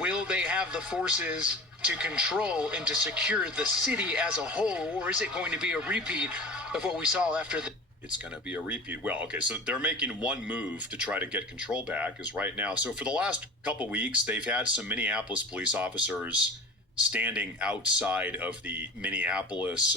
will they have the forces to control and to secure the city as a whole, or is it going to be a repeat of what we saw after the... It's going to be a repeat. Well, okay, so they're making one move to try to get control back is right now. So for the last couple weeks, they've had some Minneapolis police officers standing outside of the Minneapolis,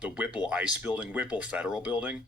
the Whipple ICE building, Whipple Federal building.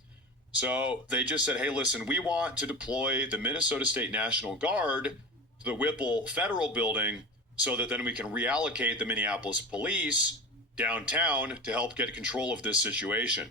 So they just said, hey, listen, we want to deploy the Minnesota State National Guard to the Whipple Federal building so that then we can reallocate the Minneapolis police downtown to help get control of this situation.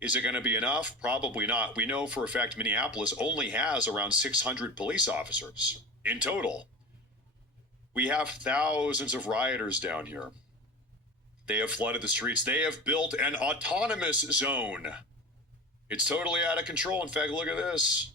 Is it going to be enough? Probably not. We know for a fact Minneapolis only has around 600 police officers in total. We have thousands of rioters down here. They have flooded the streets. They have built an autonomous zone. It's totally out of control. In fact, look at this.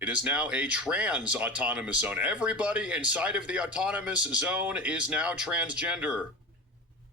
It is now a trans autonomous zone. Everybody inside of the autonomous zone is now transgender.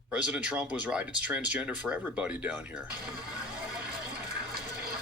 President Trump was right. It's transgender for everybody down here.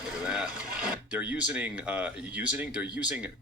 Look at that. They're using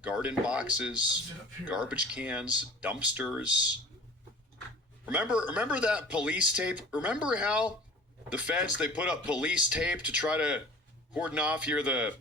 garden boxes, garbage cans, dumpsters. Remember that police tape? Remember how the feds, they put up police tape to try to cordon off here the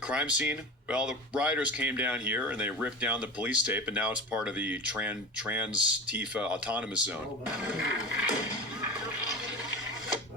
crime scene? Well, the rioters came down here and they ripped down the police tape, and now it's part of the trans Tifa autonomous zone.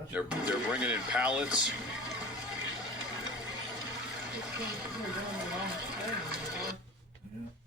They're bringing in pallets.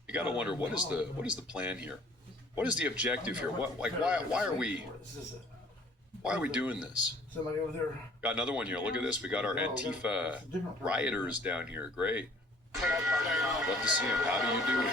You got to wonder, what is the plan here? What is the objective here? Why are we doing this? Somebody over there. Got another one here. Look at this. We got our Antifa rioters down here. Great. Love to see them. How do you do?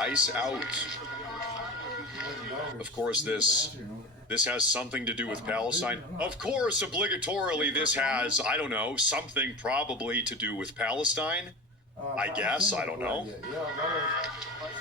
Ice out. Of course, this has something to do with Palestine. Of course, obligatorily, this has, I don't know, something probably to do with Palestine. I guess. I don't know.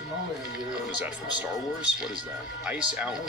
What is that from Star Wars? What is that? Ice out.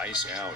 Ice out.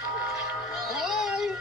Hi!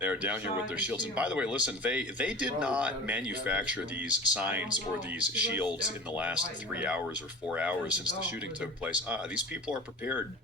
They're down here with their shields. And by the way, listen, they did not manufacture these signs or these shields in the last 3 hours or 4 hours since the shooting took place. These people are prepared.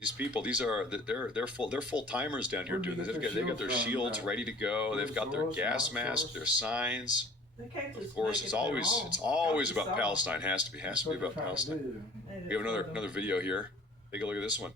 These people, they're full timers down here doing this. They've got their shields ready to go. They've got their gas masks, their signs. They can't just Of course, make it's it their always own. about Palestine. Has to be about Palestine. We have another video here. Take a look at this one.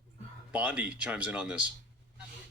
Bondi chimes in on this.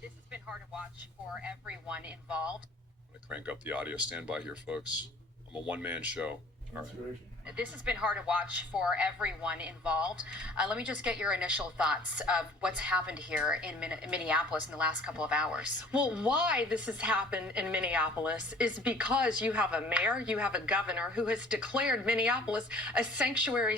This has been hard to watch for everyone involved. I'm gonna crank up the audio. Stand by here, folks. I'm a one-man show. All right. This has been hard to watch for everyone involved. Let me just get your initial thoughts of what's happened here in Minneapolis in the last couple of hours. Well, why this has happened in Minneapolis is because you have a mayor, you have a governor who has declared Minneapolis a sanctuary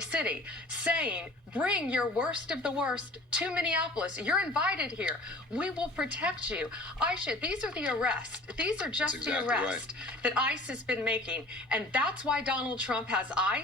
city, saying, bring your worst of the worst to Minneapolis. You're invited here. We will protect you. Aisha, these are the arrests. These are just the arrests that ICE has been making. And that's why Donald Trump has ICE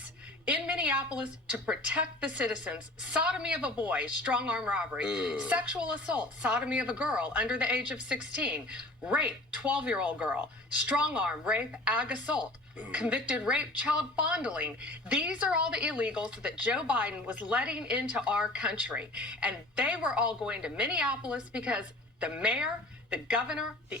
in Minneapolis to protect the citizens. Sodomy of a boy, strong arm robbery, sexual assault, sodomy of a girl under the age of 16, rape, 12-year-old girl, strong arm, rape, ag assault, convicted rape, child fondling. These are all the illegals that Joe Biden was letting into our country. And they were all going to Minneapolis because the mayor, the governor, the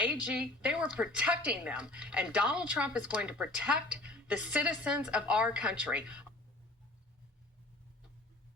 AG, they were protecting them. And Donald Trump is going to protect the citizens of our country.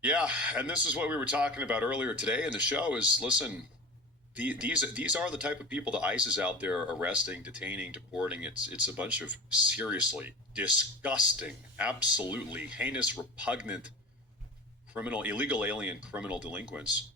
Yeah, and this is what we were talking about earlier today in the show is, listen, these are the type of people that ICE is out there arresting, detaining, deporting. It's a bunch of seriously disgusting, absolutely heinous, repugnant illegal alien criminal delinquents.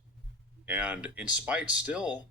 And in spite still,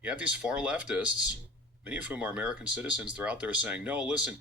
you have these far leftists, many of whom are American citizens. They're out there saying, no, listen,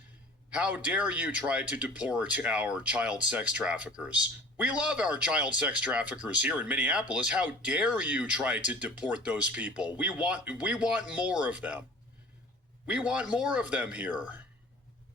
how dare you try to deport our child sex traffickers? We love our child sex traffickers here in Minneapolis. How dare you try to deport those people? We want more of them. We want more of them here.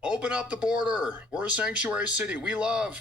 Open up the border. We're a sanctuary city. We love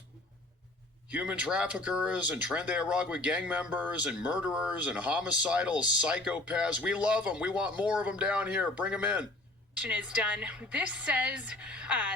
human traffickers and Trende Aragua gang members and murderers and homicidal psychopaths. We love them. We want more of them down here. Bring them in. Is done. This says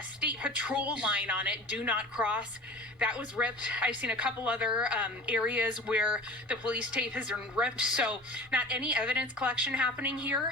state patrol line on it, do not cross. That was ripped. I've seen a couple other areas where the police tape has been ripped, so not any evidence collection happening here.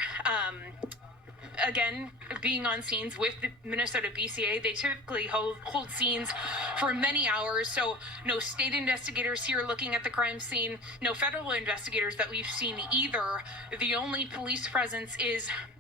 Again, being on scenes with the Minnesota BCA, they typically hold scenes for many hours, so no state investigators here looking at the crime scene, no federal investigators that we've seen either. The only police presence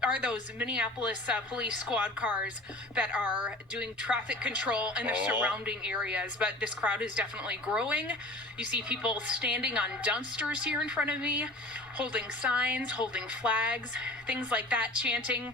are those Minneapolis police squad cars that are doing traffic control in the surrounding areas, but this crowd is definitely growing. You see people standing on dumpsters here in front of me, holding signs, holding flags, things like that, chanting.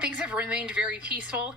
Things have remained very peaceful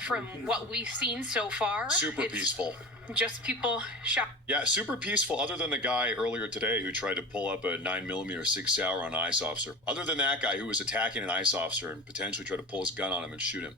from what we've seen so far. Super peaceful. Just people shocked. Yeah, super peaceful, other than the guy earlier today who tried to pull up a 9mm 6 Sauer on an ICE officer. Other than that guy who was attacking an ICE officer and potentially tried to pull his gun on him and shoot him.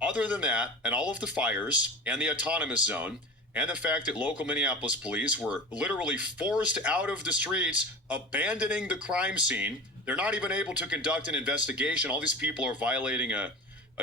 Other than that, and all of the fires and the autonomous zone, and the fact that local Minneapolis police were literally forced out of the streets, abandoning the crime scene. They're not even able to conduct an investigation. All these people are violating a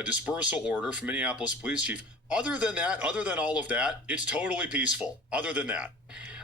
dispersal order from Minneapolis police chief. Other than that, other than all of that, it's totally peaceful. Other than that.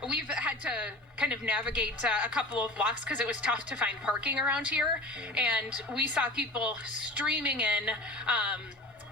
We've had to kind of navigate a couple of blocks because it was tough to find parking around here. And we saw people streaming in.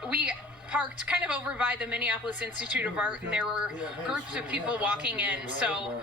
We parked kind of over by the Minneapolis Institute of Art, and there were groups of people walking in. So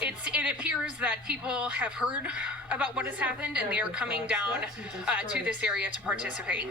it appears that people have heard about what has happened, and they are coming down to this area to participate.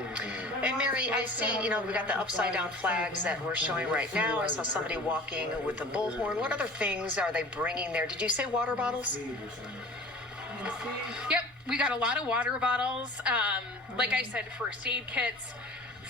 And Mary, I see, we got the upside down flags that we're showing right now. I saw somebody walking with a bullhorn. What other things are they bringing there? Did you say water bottles? Yep, we got a lot of water bottles. Like I said, first aid kits,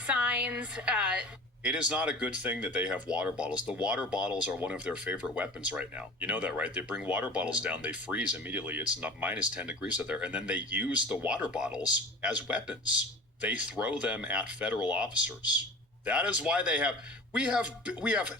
signs. It is not a good thing that they have water bottles. The water bottles are one of their favorite weapons right now. You know that, right? They bring water bottles down, they freeze immediately. It's not minus 10 degrees out there. And then they use the water bottles as weapons. They throw them at federal officers. That is why we have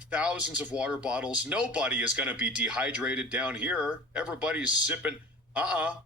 thousands of water bottles. Nobody is going to be dehydrated down here. Everybody's sipping.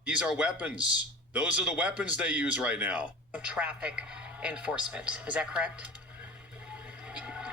These are weapons. Those are the weapons they use right now. Traffic enforcement. Is that correct?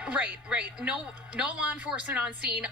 Right. No law enforcement on scene.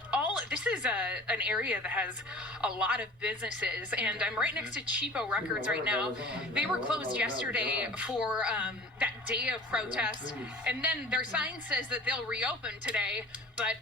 This is an area that has a lot of businesses, and I'm right next to Cheapo Records right now. They were closed yesterday for that day of protest, and then their sign says that they'll reopen today, but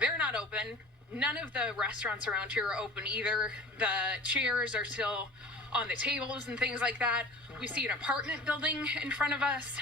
they're not open. None of the restaurants around here are open either. The chairs are still on the tables and things like that. We see an apartment building in front of us.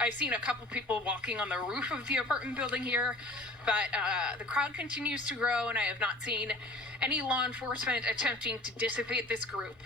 I've seen a couple people walking on the roof of the apartment building here, but the crowd continues to grow, and I have not seen any law enforcement attempting to dissipate this group.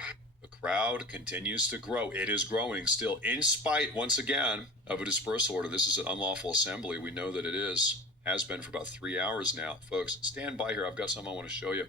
The crowd continues to grow. It is growing still, in spite, once again, of a dispersal order. This is an unlawful assembly. We know that it has been for about 3 hours now. Folks, stand by here. I've got something I want to show you.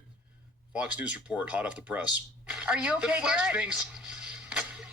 Fox News report, hot off the press. Are you okay, Garrett? Flashbangs.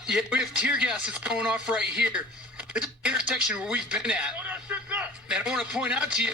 Yeah, we have tear gas that's going off right here. This is the intersection where we've been at. And I want to point out to you,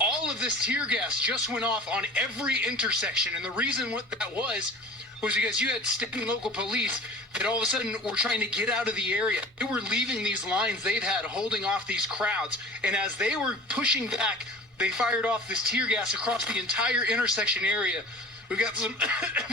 all of this tear gas just went off on every intersection. And the reason what that was because you had state and local police that all of a sudden were trying to get out of the area. They were leaving these lines they've had holding off these crowds. And as they were pushing back, they fired off this tear gas across the entire intersection area. We've got some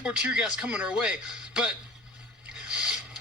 more tear gas coming our way. But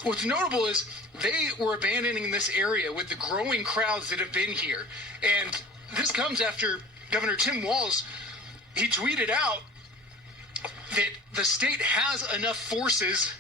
what's notable is they were abandoning this area with the growing crowds that have been here. And this comes after Governor Tim Walz, he tweeted out that the state has enough forces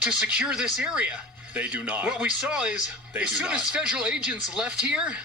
to secure this area. They do not. What we saw is as soon as federal agents left here,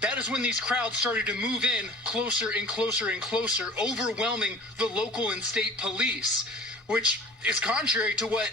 that is when these crowds started to move in closer and closer and closer, overwhelming the local and state police, which is contrary to what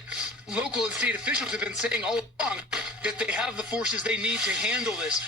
local and state officials have been saying all along, that they have the forces they need to handle this.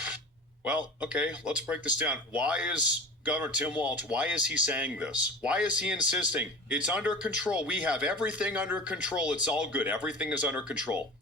Well, okay, let's break this down. Why is Governor Tim Walz, why is he saying this? Why is he insisting it's under control? We have everything under control. It's all good. Everything is under control.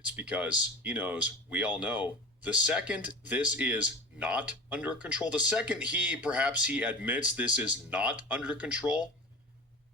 It's because he knows, we all know, the second this is not under control, the second he admits this is not under control,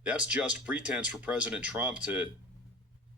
that's just pretense for President Trump to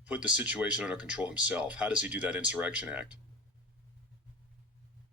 put the situation under control himself. How does he do that? Insurrection Act.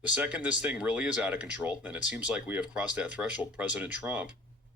The second this thing really is out of control, and it seems like we have crossed that threshold, President Trump,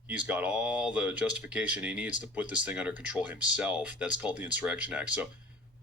he's got all the justification he needs to put this thing under control himself. That's called the Insurrection Act. So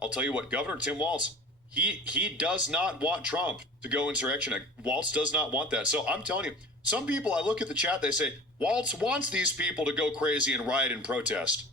I'll tell you what, Governor Tim Walz, he does not want Trump to go Insurrection Act. Walz does not want that. So I'm telling you, some people, I look at the chat, they say, Walz wants these people to go crazy and riot and protest.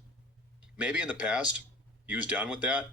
Maybe in the past, he was down with that.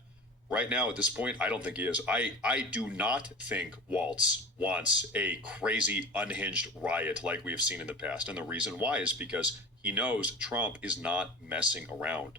Right now, at this point, I don't think he is. I do not think Walz wants a crazy, unhinged riot like we have seen in the past. And the reason why is because he knows Trump is not messing around.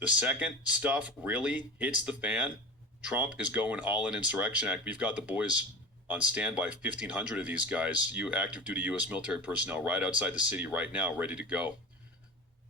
The second stuff really hits the fan, Trump is going all in Insurrection Act. We've got the boys on standby, 1,500 of these guys, active duty U.S. military personnel right outside the city right now, ready to go.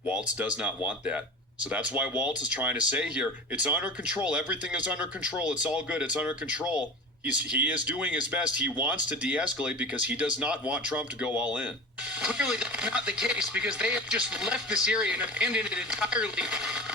Walz does not want that. So that's why Walz is trying to say here, it's under control. Everything is under control. It's all good. It's under control. He is doing his best. He wants to de-escalate because he does not want Trump to go all in. Clearly that's not the case because they have just left this area and abandoned it entirely,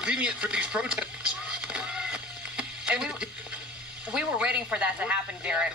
leaving it for these protesters. And we were waiting for that to happen, Garrett,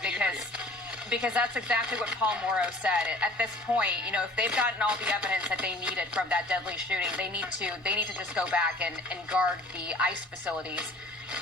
because that's exactly what Paul Morrow said. At this point, if they've gotten all the evidence that they needed from that deadly shooting, they need to just go back and guard the ICE facilities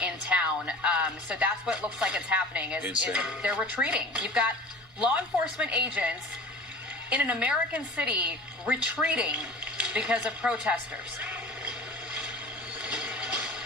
in town. So that's what looks like it's happening. Is they're retreating. You've got law enforcement agents in an American city retreating because of protesters.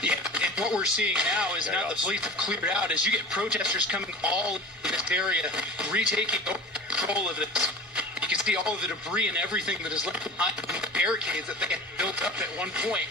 Yeah, and what we're seeing now is now the police have cleared out as you get protesters coming all in this area, retaking control of this. You can see all of the debris and everything that is left behind from the barricades that they had built up at one point.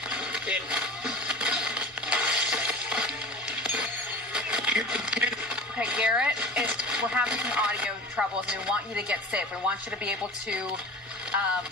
Okay, Garrett, we're having some audio troubles, and we want you to get safe. We want you to be able to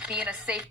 be in a safe...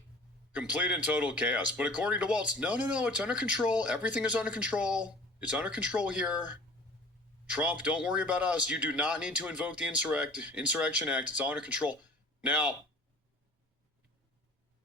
Complete and total chaos. But according to Walz, no, it's under control. Everything is under control. It's under control here. Trump, don't worry about us. You do not need to invoke the Insurrection Act. It's all under control. Now,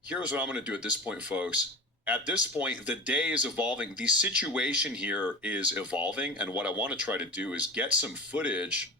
here's what I'm going to do at this point, folks. At this point, the day is evolving. The situation here is evolving. And what I want to try to do is get some footage.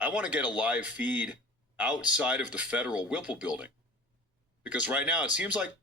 I want to get a live feed outside of the federal Whipple building. Because right now it seems like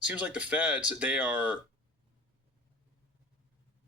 the feds, they are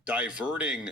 diverting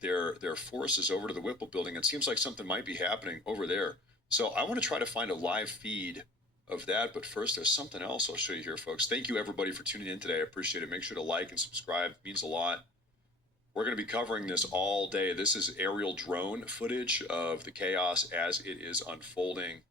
their forces over to the Whipple building. It seems like something might be happening over there. So I want to try to find a live feed of that. But first, there's something else I'll show you here, folks. Thank you, everybody, for tuning in today. I appreciate it. Make sure to like and subscribe. It means a lot. We're going to be covering this all day. This is aerial drone footage of the chaos as it is unfolding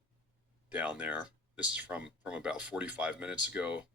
down there. This is from about 45 minutes ago.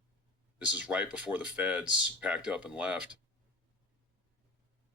This is right before the feds packed up and left,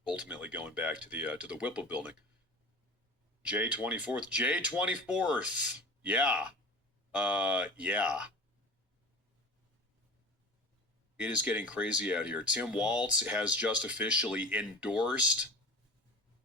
ultimately going back to the Whipple building. J24th. Yeah. Yeah. It is getting crazy out here. Tim Walz has just officially endorsed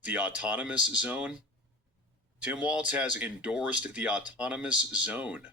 the autonomous zone. Tim Walz has endorsed the autonomous zone,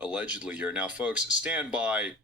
allegedly here. Now, folks, stand by.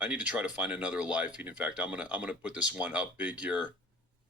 I need to try to find another live feed. In fact, I'm gonna put this one up big here.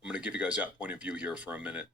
I'm gonna give you guys that point of view here for a minute.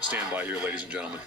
Stand by here, ladies and gentlemen.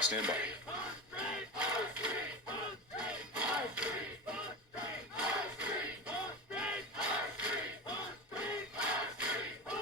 Stand by.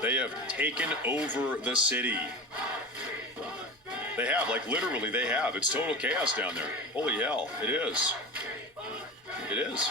They have taken over the city. They have, like literally they have. It's total chaos down there. Holy hell, it is. It is.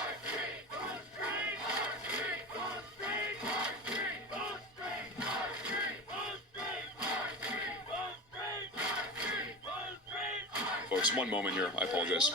Folks, one moment here. I apologize.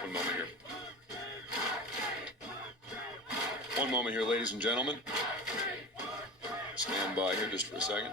One moment here. One moment here, ladies and gentlemen. Stand by here just for a second.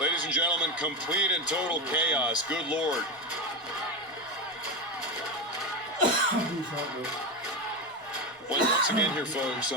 Ladies and gentlemen, complete and total chaos. Good Lord. Once again here, folks,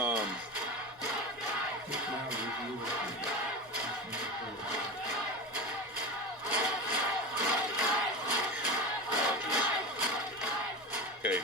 okay.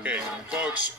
Okay, folks.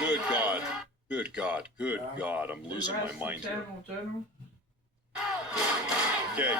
Good God. Good God. Good God. I'm losing my mind here. Okay.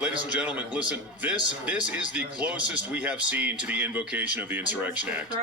Ladies and gentlemen, listen, this is the closest we have seen to the invocation of the Insurrection Act.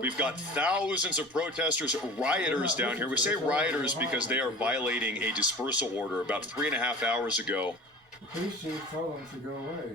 We've got thousands of protesters, rioters down here. We say rioters because they are violating a dispersal order about 3.5 hours ago The police chief told them to go away.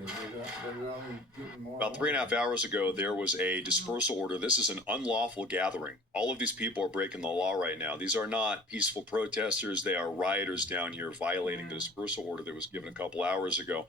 They're only getting more. About 3.5 hours ago, there was a dispersal order. This is an unlawful gathering. All of these people are breaking the law right now. These are not peaceful protesters. They are rioters down here violating the dispersal order that was given a couple hours ago.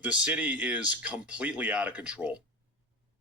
The city is completely out of control.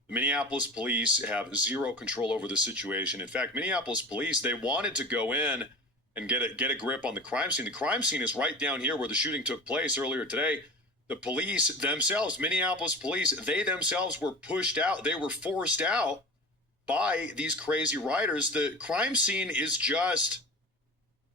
The Minneapolis police have zero control over the situation. In fact, Minneapolis police, they wanted to go in and get a grip on the crime scene. The crime scene is right down here where the shooting took place earlier today. The police themselves, Minneapolis police, they themselves were pushed out. They were forced out by these crazy rioters. The crime scene is just,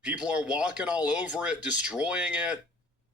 people are walking all over it, destroying it.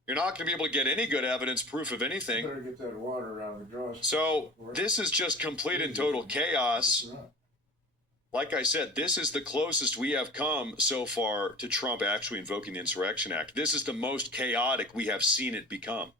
You're not going to be able to get any good evidence, proof of anything. Better get that water around the drawer. So this is just complete and total chaos. Like I said, this is the closest we have come so far to Trump actually invoking the Insurrection Act. This is the most chaotic we have seen it become.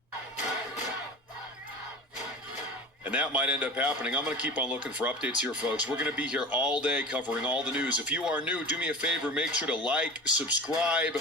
And that might end up happening. I'm going to keep on looking for updates here, folks. We're going to be here all day covering all the news. If you are new, do me a favor, make sure to like, subscribe.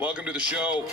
Welcome to the show.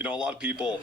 You know, a lot of people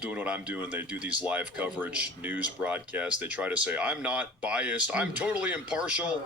doing what I'm doing. They do these live coverage news broadcasts. They try to say, I'm not biased. I'm totally impartial.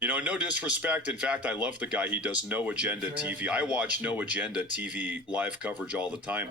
You know, no disrespect. In fact, I love the guy. He does No Agenda TV. I watch No Agenda TV live coverage all the time.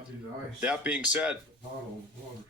That being said,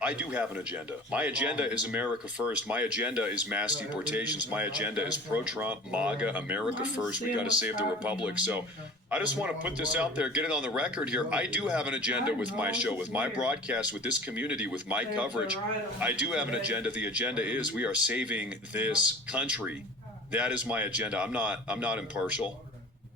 I do have an agenda. My agenda is America first. My agenda is mass deportations. My agenda is pro-Trump, MAGA, America first. We got to save the republic. So I just want to put this out there, get it on the record here. I do have an agenda with my show, with my broadcast, with this community, with my coverage. I do have an agenda. The agenda is we are saving this country. That is my agenda. I'm not impartial.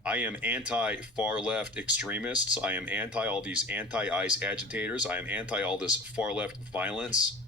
I am anti-far left extremists. I am anti all these anti-ICE agitators. I am anti all this far left violence.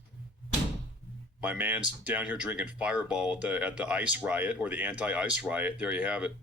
My man's down here drinking Fireball at the ICE riot, or the anti-ICE riot. There you have it.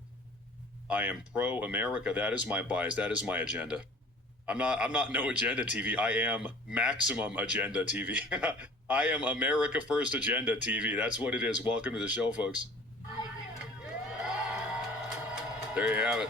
I am pro-America. That is my bias. That is my agenda. I'm not No Agenda TV. I am Maximum Agenda TV. I am America First Agenda TV. That's what it is. Welcome to the show, folks. There you have it.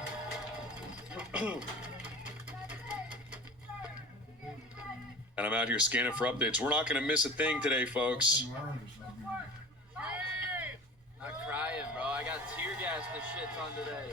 And I'm out here scanning for updates. We're not going to miss a thing today, folks. Not crying, bro. I got tear gas the shits on today.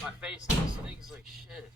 My face still stings like shit.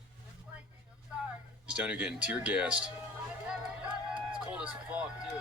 He's down here getting tear gassed. It's cold as fuck, too.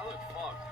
I look fucked.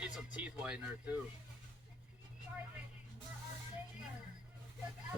Need some teeth whitener too.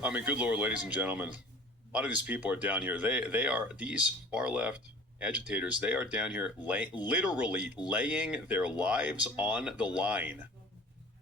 I mean, good Lord, ladies and gentlemen, a lot of these people are down here. They are, these far left agitators, they are down here literally laying their lives on the line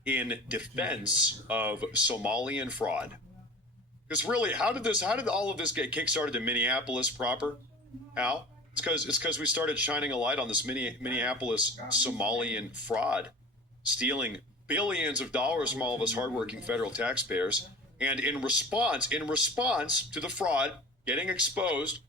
in defense of Somalian fraud. Because really, how did all of this get kickstarted in Minneapolis proper? How? It's because we started shining a light on this Minneapolis Somalian fraud, stealing billions of dollars from all of us hardworking federal taxpayers. And in response to the fraud getting exposed,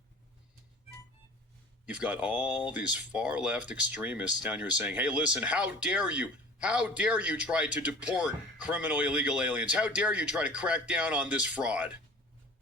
you've got all these far left extremists down here saying, hey, listen, how dare you try to deport criminal illegal aliens? How dare you try to crack down on this fraud?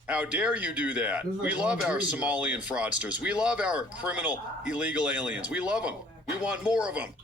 How dare you do that? We love our Somalian fraudsters. We love our criminal illegal aliens. We love them. We want more of them.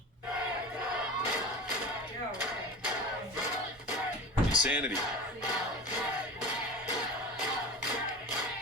Insanity.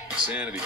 Insanity.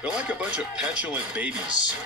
They're like a bunch of petulant babies.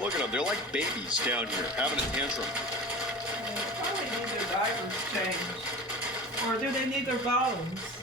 Look at them. They're like babies down here having a tantrum. Probably need their diapers changed. Or do they need their bottoms?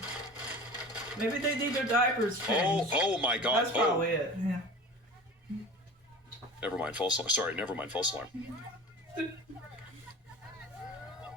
Maybe they need their diapers changed. Oh my God. That's probably it. Yeah. Never mind. False alarm. Sorry, never mind. False alarm.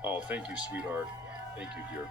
Oh, thank you, sweetheart. Thank you, dear.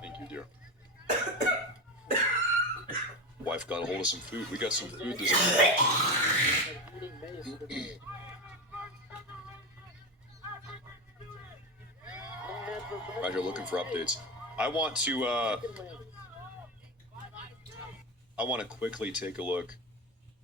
Thank you, dear. Wife got a hold of some food. We got some food this morning. Right here looking for updates. I want to quickly take a look.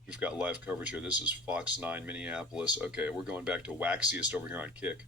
We've got live coverage here. This is Fox 9 Minneapolis. Okay, we're going back to waxiest over here on Kick.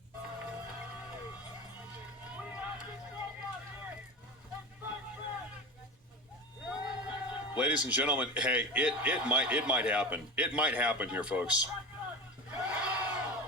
Ladies and gentlemen, hey, it might happen. It might happen here, folks.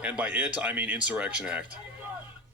And by it, I mean Insurrection Act.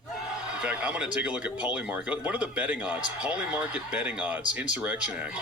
In fact, I'm going to take a look at Polymarket. What are the betting odds? Polymarket betting odds, Insurrection Act.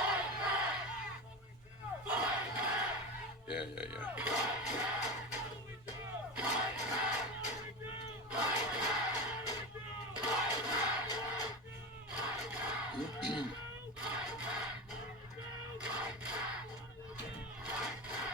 Yeah.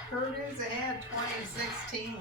Purdue's ahead 20-16.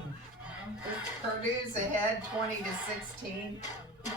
Purdue's ahead 20-16.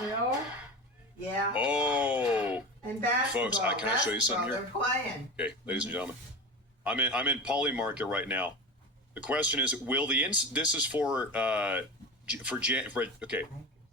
They are? Yeah. Oh. And basketball. Folks, can I show you something here? They're playing. Okay, ladies and gentlemen. I'm in Polymarket right now. The question is, will the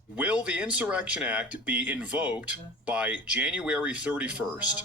will the Insurrection Act be invoked by January 31st?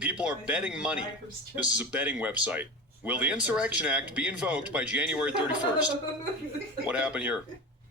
People are betting money. This is a betting website. Will the Insurrection Act be invoked by January 31st? What happened here?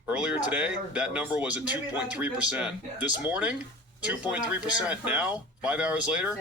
Earlier today, that number was at 2.3%. This morning, 2.3%. Now, 5 hours later,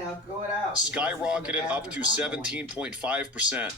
skyrocketed up to 17.5%.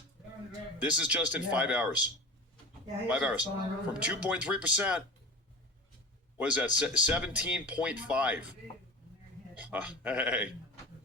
This is just in 5 hours. 5 hours. From 2.3%, what is that? 17.5.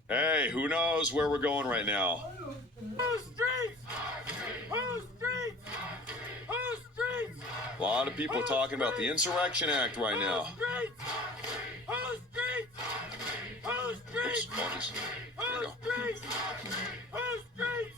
Hey, who knows where we're going right now? Who's streets? Who's streets? Who's streets? A lot of people talking about the Insurrection Act right now. Who's streets? Who's streets? Oops, Who's streets? Who's streets?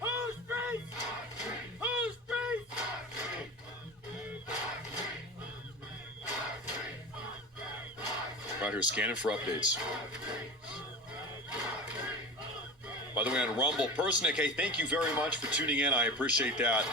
Who's streets? Who's streets? Right here, scanning for updates. By the way, on Rumble, Persnick, hey, thank you very much for tuning in. I appreciate that.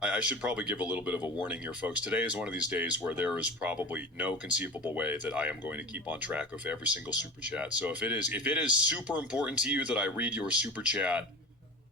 I should probably give a little bit of a warning here, folks. Today is one of these days where there is probably no conceivable way that I am going to keep on track of every single super chat. So if it is super important to you that I read your super chat,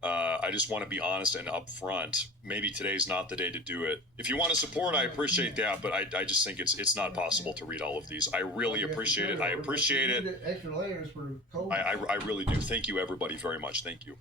I just want to be honest and upfront. Maybe today's not the day to do it. If you want to support, I appreciate that, but I just think it's not possible to read all of these. I really appreciate it. I appreciate it. Extra layers for cold. I really do. Thank you, everybody, very much. Thank you.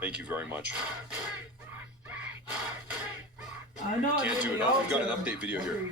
Thank you very much. I know. Can't do it. Oh, we've got an update video here.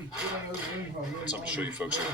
Something to show you folks here.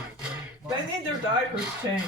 They need their diapers changed.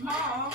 Mom.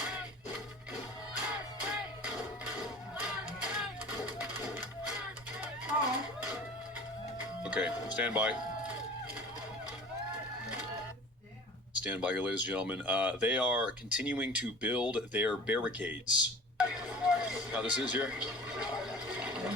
Mom. Okay, stand by. Stand by here, ladies and gentlemen. They are continuing to build their barricades. How this is here?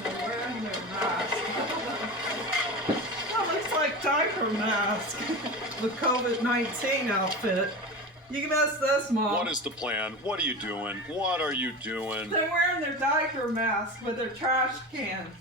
They're wearing their mask. That looks like diaper mask. The COVID-19 outfit. You can ask this, Mom. What is the plan? What are you doing? What are you doing? They're wearing their diaper mask with their trash cans.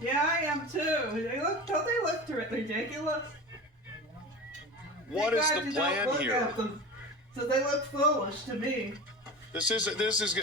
Yeah, I am too. Don't they look ridiculous? What is the plan here? So they look foolish to me. This is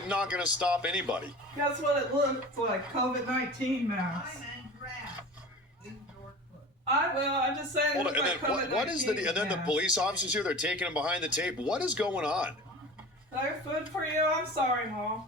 not going to stop anybody. That's what it looks like. COVID-19 mask. I'm just saying. Hold on, and then what is and then the police officers here? They're taking them behind the tape. What is going on? There's food for you. I'm sorry, Mom.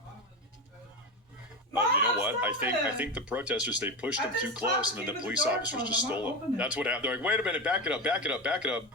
Oh, you know what? I think the protesters, they pushed them too close, and then the police officers just stole them. That's what happened. They're like, wait a minute, back it up, back it up, back it up.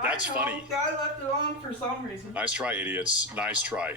That's funny. I left it on for some reason. Nice try, idiots. Nice try.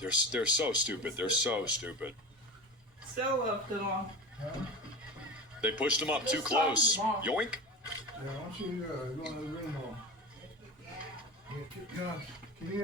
They're so stupid. They're so stupid. Still left it on. They pushed them up too close. Yoink. Yeah, why don't you go in the room more?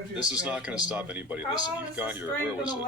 This is not going to stop anybody. Listen, you've got your. Where was it?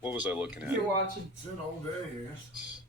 What was I looking at? You're watching It's in all day, yes.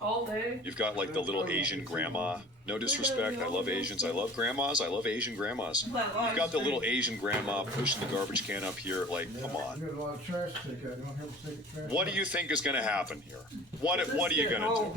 all day. You've got like the little Asian grandma. No disrespect, I love Asians, I love grandmas, I love Asian grandmas. You've got the little Asian grandma pushing the garbage can up here, like, come on. You got a lot of trash to take out. You don't have to take the trash What do out. you think is gonna happen here? What are you gonna do?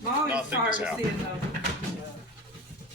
Mommy's Nothing tired is of happening. seeing them.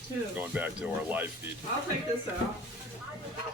Too. Going back to our live feed. I'll take this out.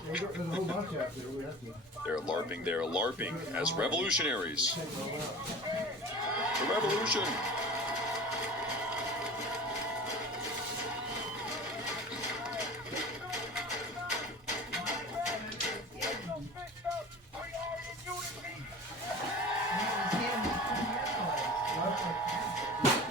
There's a whole bunch out there. We have to They're LARPing as revolutionaries. take them all out. The revolution!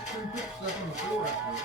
Pretty quick stuff on the floor out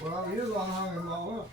there. Well, he is on hung them all up.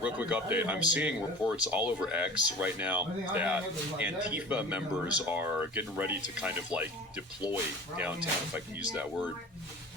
Real quick update. I'm seeing reports all over X right now that Antifa members are getting ready to kind of like deploy downtown, if I can use that word.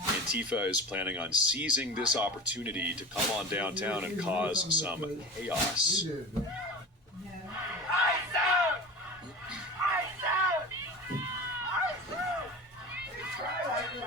Antifa is planning on seizing this opportunity to come on downtown and cause some chaos.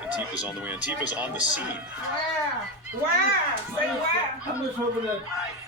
Antifa's on the way. Antifa's on the scene. Wow! Say wow! I'm just hoping that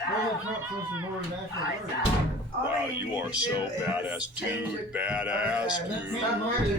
Donald Trump puts some more national guard. Wow, you are so badass, dude. Badass, dude. Dan Bondi,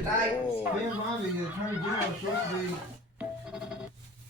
the Attorney General, is supposed to be.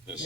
This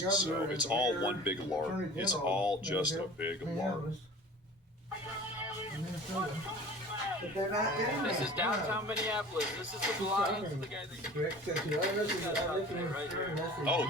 is so, it's all one big LARP. It's all just a big LARP. But they're not doing This is that. downtown Minneapolis. This is the belongings of the guy that Oh.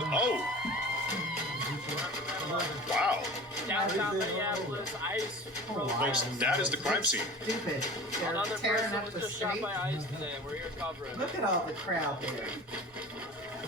Wow. downtown Minneapolis, ICE. Folks, that is the crime scene. Stupid. They're Another tearing person up was the just shot street. by ICE today. We're here covering. Look at all the crowd there.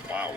Wow.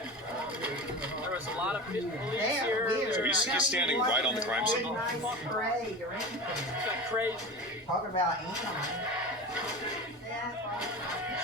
There was a lot of police They are here. weird. So he's standing right on the crime scene. Nice parade or anything. It's crazy. Talk about animals.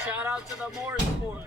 Shout out to the Morris Force.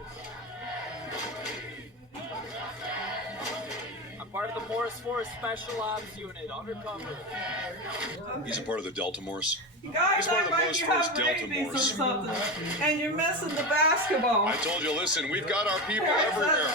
I'm part of the Morris Force Special Ops Unit, undercover. He's a part of the Delta Morse. You guys He's one of act the like Morse you Force have Delta babies or Morse. something, and you're missing the basketball. I told you, listen, we've got our people everywhere.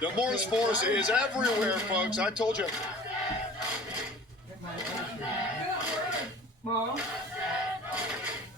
The Morse Force is everywhere, folks. I told you. Mom?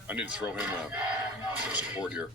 I need to throw him some support here.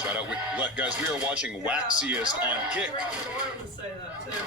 Shout out, guys, we are watching Waxiest on Kick. Say that too.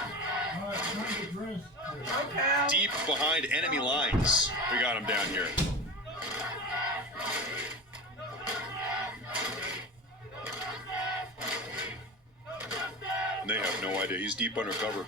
Okay. Deep behind enemy lines. We got him down here. And they have no idea. He's deep undercover.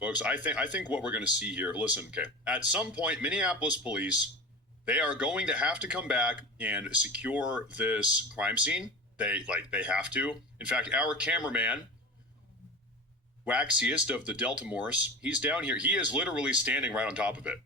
Folks, I think what we're going to see here, listen, okay, at some point, Minneapolis police, they are going to have to come back and secure this crime scene. They have to. In fact, our cameraman, Waxiest of the Delta Morse, he's down here. He is literally standing right on top of it.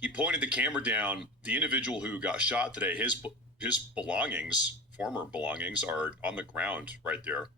He pointed the camera down. The individual who got shot today, his belongings, former belongings, are on the ground right there.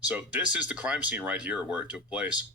So this is the crime scene right here where it took place.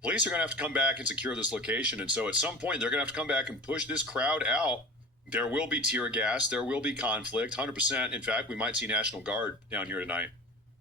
Police are going to have to come back and secure this location. And so at some point, they're going to have to come back and push this crowd out. There will be tear gas. There will be conflict, 100%. In fact, we might see National Guard down here tonight.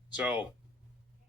So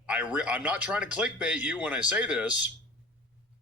I'm not trying to clickbait you when I say this.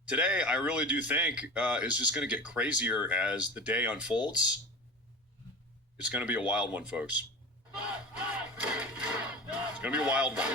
Today, I really do think it's just going to get crazier as the day unfolds. It's going to be a wild one, folks. It's going to be a wild one.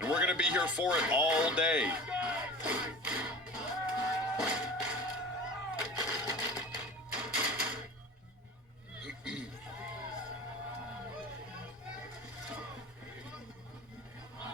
And we're going to be here for it all day.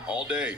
All day.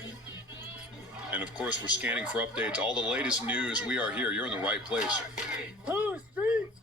And of course, we're scanning for updates. All the latest news, we are here. You're in the right place. Who streets?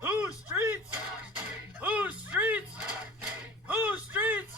Who streets? Who streets? Who streets?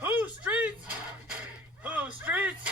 Who streets? Who streets?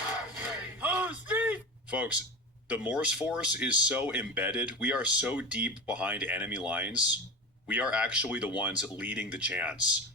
Who streets? Folks, the Morse Force is so embedded. We are so deep behind enemy lines. We are actually the ones leading the chants.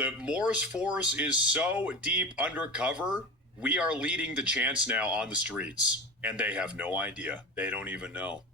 The Morris force is so deep undercover, we are leading the chants now on the streets. And they have no idea. They don't even know.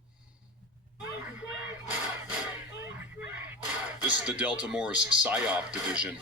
This is the Delta Morris PSYOP division.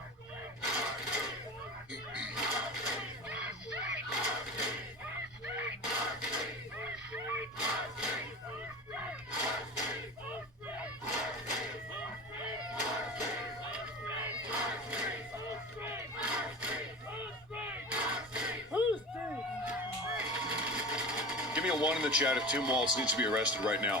Give me a 1 in the chat if Tim Waltz needs to be arrested right now.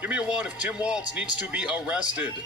Give me a 1 if Tim Waltz needs to be arrested.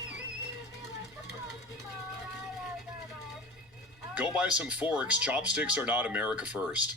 Go buy some forks. Chopsticks are not America first.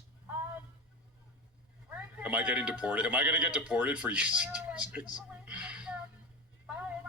Am I getting deported? Am I going to get deported for using chopsticks?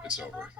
It's over.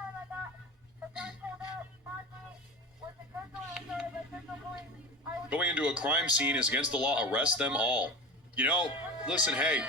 Going into a crime scene is against the law. Arrest them all. You know, listen, hey,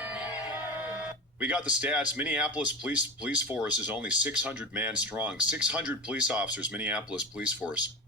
we got the stats. Minneapolis police force is only 600 man strong. 600 police officers, Minneapolis police force.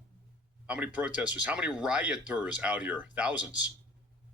How many protesters? How many rioters out here? Thousands.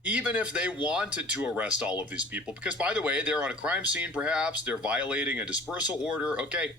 Even if they wanted to arrest all of these people, because by the way, they're on a crime scene, perhaps they're violating a dispersal order. Okay,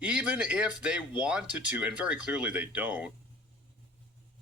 even if they wanted to, and very clearly they don't.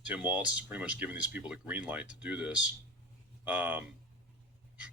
Tim Waltz is pretty much giving these people the green light to do this.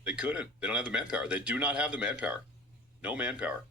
They couldn't. They don't have the manpower. They do not have the manpower. No manpower.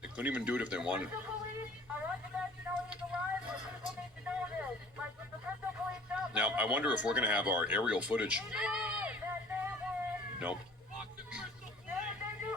They couldn't even do it if they wanted. Now, I wonder if we're going to have our aerial footage. Nope.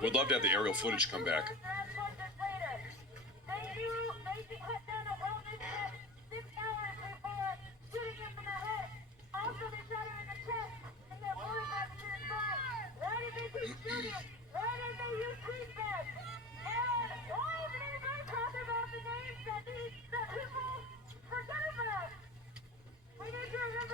We'd love to have the aerial footage come back.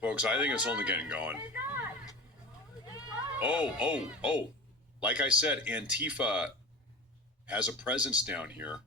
Folks, I think it's only getting going. Oh. Like I said, Antifa has a presence down here.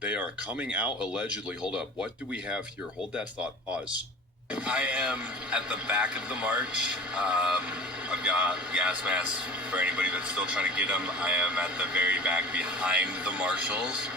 They are coming out allegedly. Hold up. What do we have here? Hold that thought. Pause. I am at the back of the march. I've got gas masks for anybody that's still trying to get them. I am at the very back behind the marshals,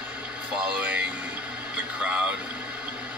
following the crowd.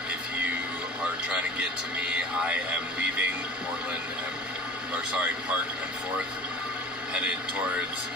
If you are trying to get to me, I am leaving Park and Fourth, headed towards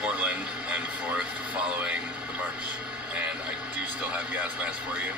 Portland and Fourth, following the march. And I do still have gas masks for you.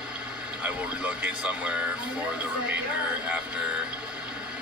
I will relocate somewhere for the remainder after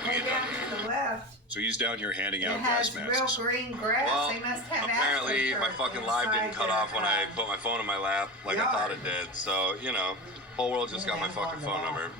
we get done here. So he's down here handing out gas masks. Real green grass. Well, They must have apparently astroturf my fucking live didn't cut off when I put my phone in my lap like I thought it did. So, you know, whole world just got my fucking phone number.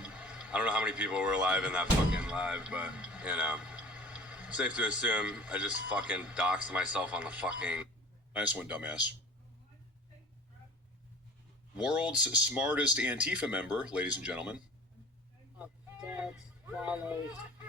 I don't know how many people were alive in that fucking live, but, you know, safe to assume I just fucking doxed myself on the fucking... Nice one, dumbass. World's smartest Antifa member, ladies and gentlemen.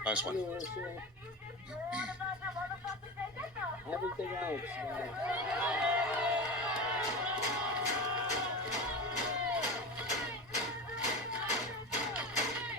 Nice one. Everything else, man.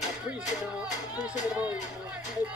I appreciate all you, man. Thank you.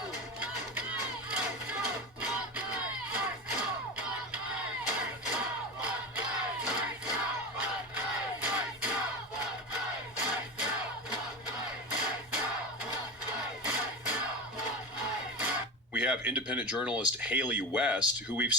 We have independent journalist Haley West, who we've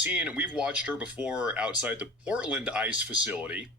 watched her before outside the Portland ICE facility.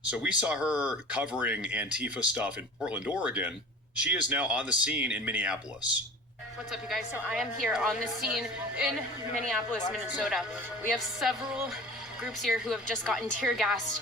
So we saw her covering Antifa stuff in Portland, Oregon. She is now on the scene in Minneapolis. What's up, you guys? So I am here on the scene in Minneapolis, Minnesota. We have several groups here who have just gotten tear gassed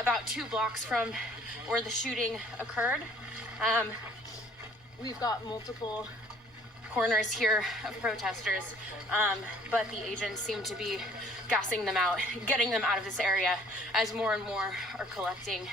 about 2 blocks from where the shooting occurred. We've got multiple corners here of protesters, but the agents seem to be gassing them out, getting them out of this area as more and more are collecting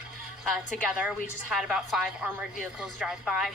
together. We just had about 5 armored vehicles drive by,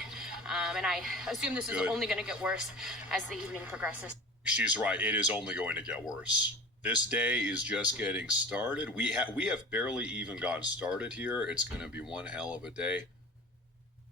and I assume this is only going to get worse as the evening progresses. She's right. It is only going to get worse. This day is just getting started. We have barely even gotten started here. It's going to be one hell of a day.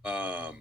We have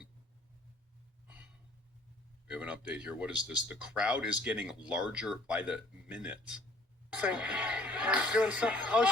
an update here. What is this? The crowd is getting larger by the minute. Oh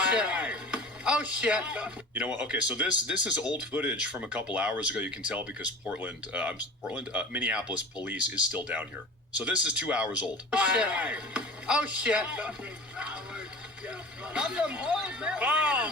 shit! Oh shit! You know what? Okay, so this is old footage from a couple hours ago. You can tell because Minneapolis police is still down here. So this is 2 hours old. Oh shit! Oh shit! It's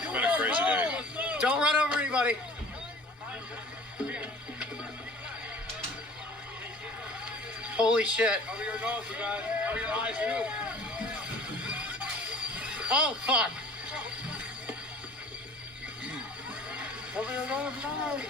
been a crazy day. Don't run over anybody. Holy shit! Cover your nose, guys. Cover your eyes too. Oh fuck! Cover your nose, guys.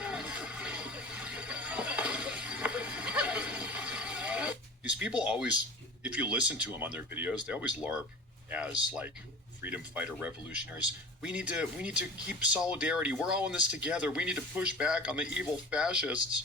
These people always, if you listen to them on their videos, they always LARP as like freedom fighter revolutionaries. We need to keep solidarity. We're all in this together. We need to push back on the evil fascists.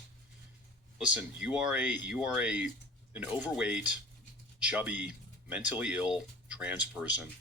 Listen, you are an overweight, chubby, mentally ill trans person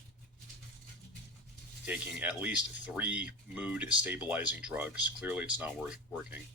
taking at least 3 mood stabilizing drugs. Clearly it's not working.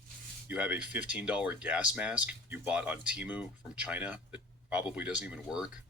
You have a $15 gas mask you bought on Temu from China that probably doesn't even work.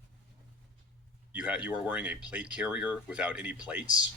You are wearing a plate carrier without any plates.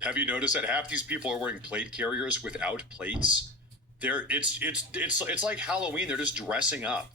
Have you noticed that half these people are wearing plate carriers without plates? It's like Halloween. They're just dressing up.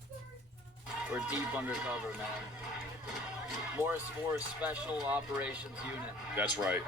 We're deep undercover, man. Morris Force Special Operations Unit. That's right.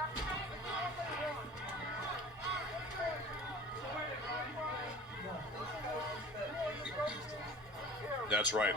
That's right.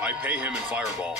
I pay him in Fireball.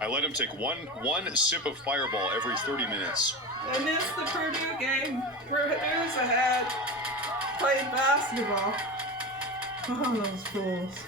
I let him take one sip of Fireball every 30 minutes. I missed the Purdue game. Purdue's ahead. Playing basketball. Oh, those fools.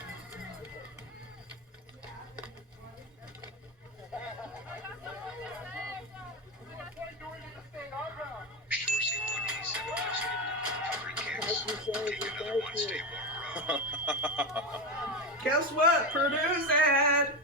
Guess what? Purdue's ahead.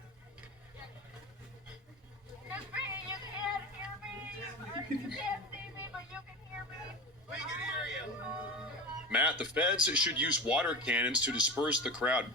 Matt, the feds should use water cannons to disperse the crowd.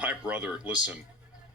My brother, listen,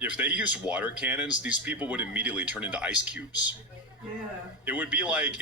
if they used water cannons, these people would immediately turn into ice cubes. Yeah. It would be like,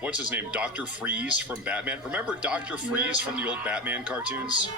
what's his name? Dr. Freeze from Batman. Remember Dr. Freeze from the old Batman cartoons?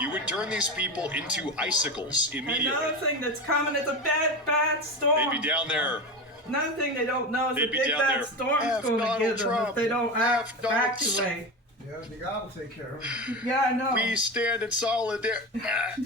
You would turn these people into icicles immediately. Another thing that's coming is a bad storm. They'd be down there. Another thing they don't know is a They'd be big down bad there. storm's F going to Donald get them Trump. if they don't evacuate. Yeah, the God will take care of them. Yeah, I know. We stand in solidarity.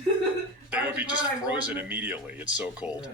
They would be just frozen immediately. It's so cold.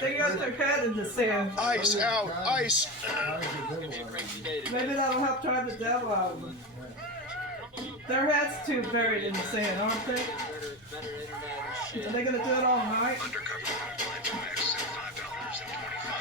They got their head in the sand. Ice out, ice. Maybe that'll help drive the devil out of them. Their head's too buried in the sand, aren't they? Are they gonna do it all night?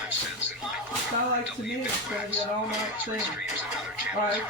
Sounds like to me it's gonna be an all night thing. Right.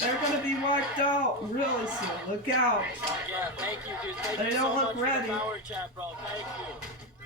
They're gonna be wiped out really soon. Look out. Yeah, thank you, dude. Thank They you don't so look much ready. For the power chat, bro. Thank you.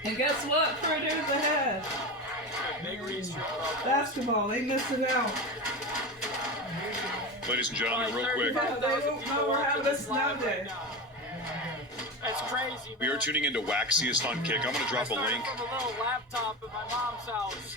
And guess what? Purdue's ahead. Big reach, bro. Basketball, they missing out. Ladies and gentlemen, real quick. They don't know we're having a snow day. That's crazy, man. We are tuning into Waxiest on Kick. I'm going to drop a link. From a little laptop at my mom's house.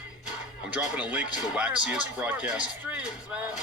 I'm dropping a link to the Waxiest broadcast. Streams, man. A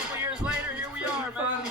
couple years later, here we are, man.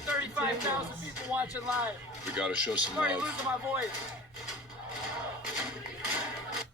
35,000 people watching live. We got to show some I'm already love. losing my voice.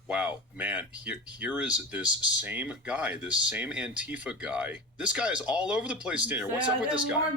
Wow, man, here is this same guy, this same Antifa guy. This guy is all over the place, Daniel. What's up with this guy?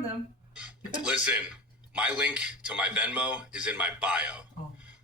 Listen, my link to my Venmo is in my bio.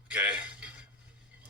Okay?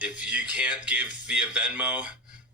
If you can't give via Venmo,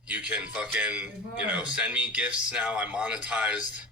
you can fucking, send me gifts now. I'm monetized.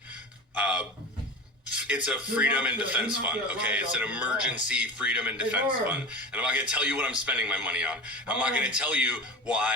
It's a freedom and defense fund, okay? It's an emergency freedom and defense fund. And I'm not going to tell you what I'm spending my money on. I'm not going to tell you why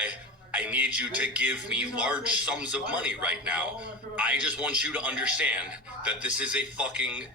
I need you to give me large sums of money right now. I just want you to understand that this is a fucking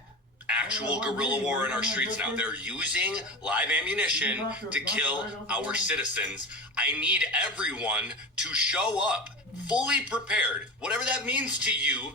actual guerrilla war in our streets now. They're using live ammunition to kill our citizens. I need everyone to show up fully prepared, whatever that means to you,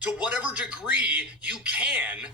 to whatever degree you can,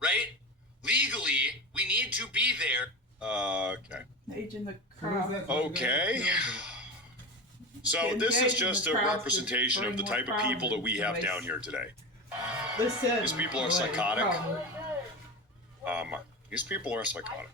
right? Legally, we need to be there. Okay. Aging the crowd. Okay. So this is just a representation of the type of people that we have down here today. These people are psychotic. These people are psychotic.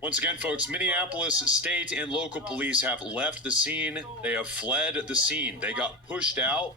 Once again, folks, Minneapolis state and local police have left the scene. They have fled the scene. They got pushed out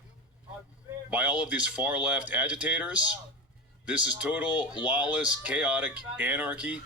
by all of these far-left agitators. This is total lawless, chaotic anarchy.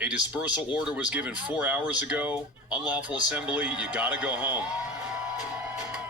A dispersal order was given 4 hours ago. Unlawful assembly, you gotta go home.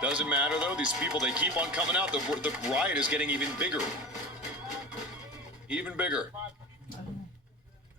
Doesn't matter, though. These people, they keep on coming out. The riot is getting even bigger. Even bigger.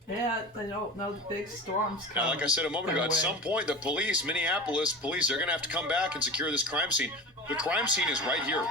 Yeah, they don't know the big storms coming. Now, like I said a moment ago, at some point, the police, Minneapolis police, they're going to have to come back and secure this crime scene. The crime scene is right here,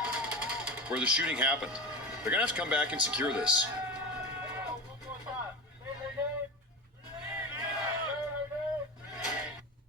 where the shooting happened. They're going to have to come back and secure this.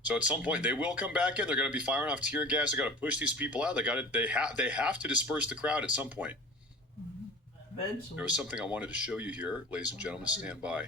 So at some point, they will come back in. They're going to be firing off tear gas. They got to push these people out. They have to disperse the crowd at some point. Eventually. There was something I wanted to show you here, ladies and gentlemen. Stand by.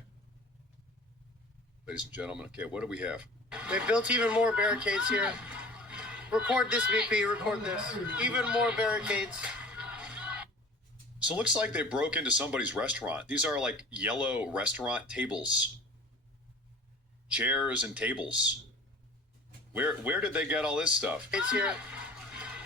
Ladies and gentlemen, okay, what do we have? They built even more barricades here. Record this, VP, record this. Even more barricades. So it looks like they broke into somebody's restaurant. These are like yellow restaurant tables. Chairs and tables. Where did they get all this stuff? It's here.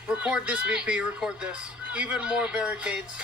Record this, VP, record this. Even more barricades.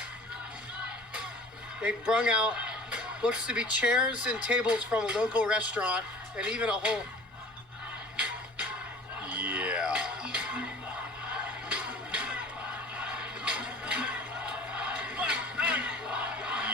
They brung out looks to be chairs and tables from a local restaurant, and even a whole... Yeah.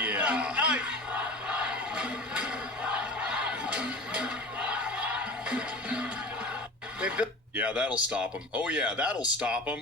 Yeah. Yeah, that'll stop them. Oh yeah, that'll stop them.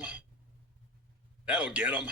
That'll get them.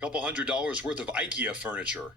Couple $100 worth of IKEA furniture.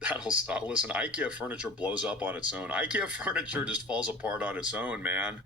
That'll stop. Listen, IKEA furniture blows up on its own. IKEA furniture just falls apart on its own, man.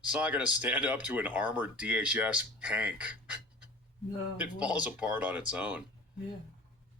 It's not going to stand up to an armored DHS tank. No. It falls apart on its own. Yeah.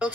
I'm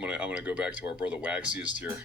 gonna go back to our brother Waxiest here.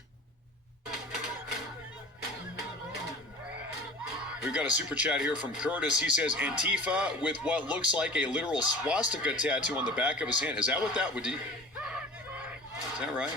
We've got a super chat here from Curtis. He says, Antifa with what looks like a literal swastika tattoo on the back of his hand. Is that what that would be? Is that right?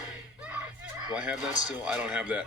Do I have that still? I don't have that.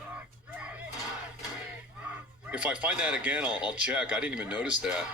If I find that again, I'll check. I didn't even notice that.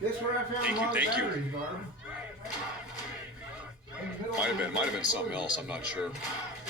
Guess where I found Thank you. batteries, Barb? Might have been something else. I'm not sure.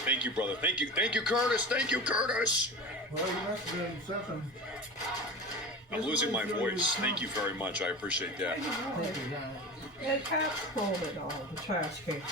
Thank you, brother. Thank you, Curtis. Thank you, Curtis. Well, you must have been something. I'm losing my voice. Thank you very much. I appreciate that. Yeah, cats pulled it all, the trash can.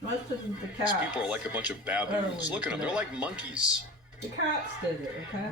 Most of the cats. These people are like a bunch of baboons. Look at them. They're like monkeys. The cats did it, okay?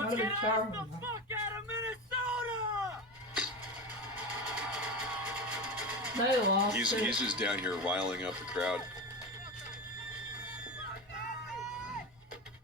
Not a big shower. They lost He's just down here riling up the crowd.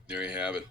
There you have it.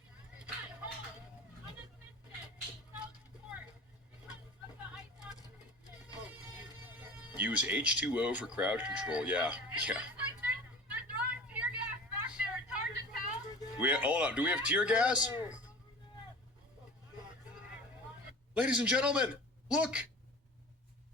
Use H2O for crowd control. Yeah. Hold up. Do we have tear gas? Ladies and gentlemen, look.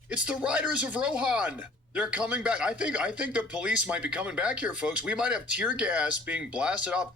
It's the Riders of Rohan. They're coming back. I think the police might be coming back here, folks. We might have tear gas being blasted up.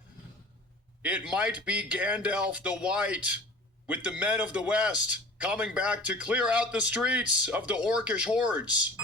It might be Gandalf the White with the men of the West coming back to clear out the streets of the orcish hordes.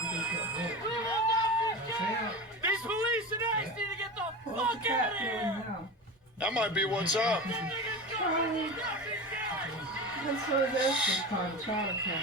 These police tonight need to get the fuck out of here! That might be what's up. That's what it is this time, Chinatown.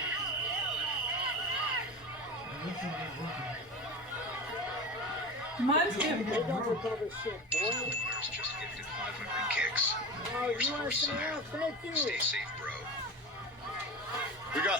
Reminds me of They don't recover shit, boy. Just gifted 500 kicks. Oh, USAF, thank you. Stay safe, bro.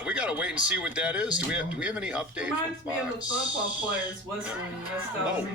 We gotta wait and see what that is. Do we have any updates? Reminds me of the football players whistling and stuff.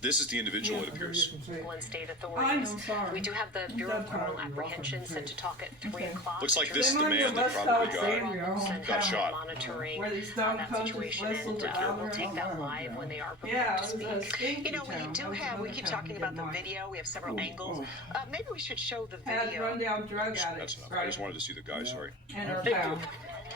This is the individual, it appears. And state authorities. I'm sorry. We do have the Bureau of Criminal Apprehension set to talk at 3 o'clock. Looks like this is the man that probably got shot. Monitoring where these dumb that countries situation, whistled and down we'll there. take that live when they are prepared Yeah, to it was a speak. stinky You know, we town. do It was have, we another keep town talking we about the didn't like. video. We have several angles. Maybe we should show the Had video. rundown drug That's addicts, enough. I right? just wanted to see the guy, sorry. In our town.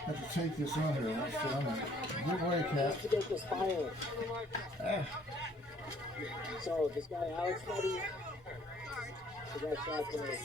I have to take this on here. Let's get on there. Get away, Cat. To get this fire. Ah. So, this guy Alex, buddy, he got shot today.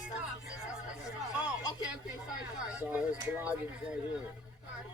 Oh, okay, sorry. So his belongings right here.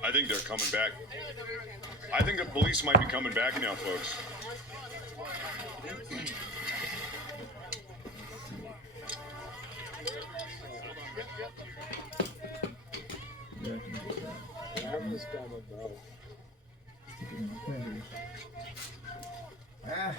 I think they're coming back. I think the police might be coming back now, folks. Everyone's coming, bro. Sticking my fingers. Ah.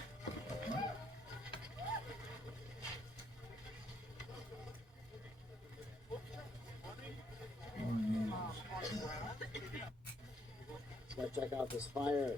Let's go check out this fire.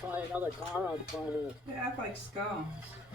Probably another car on fire. They act like scums.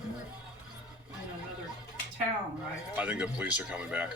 In another town, right? I think the police are coming back.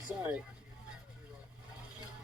Sorry.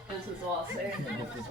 This is Los Angeles.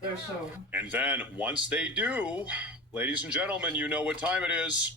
They're so. And then, once they do, ladies and gentlemen, you know what time it is.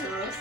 Yes.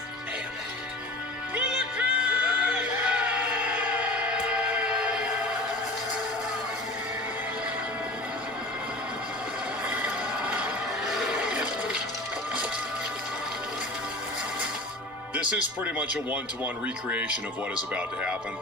This is pretty much a one-to-one recreation of what is about to happen.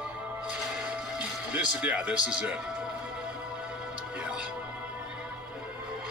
This is it. Yeah.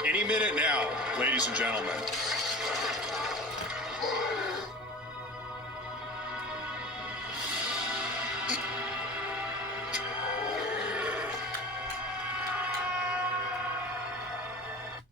Any minute now, ladies and gentlemen.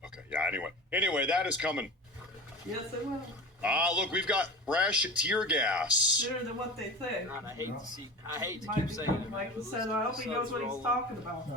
Okay, yeah, anyway, that is coming. Yes, it will. Ah, look, we've got fresh tear gas. Better than what they think. God, I hate to Might keep be saying coming, it. like you said, I hope he knows what he's talking about.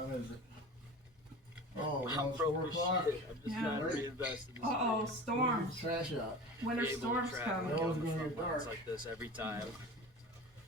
Oh, I'm it's broke 4 as o'clock. shit. I'm just trying to reinvest in this. Uh-oh, storms. Trash out. Winter Be able to storms travel coming. It's on gonna front get lines dark. like this every time.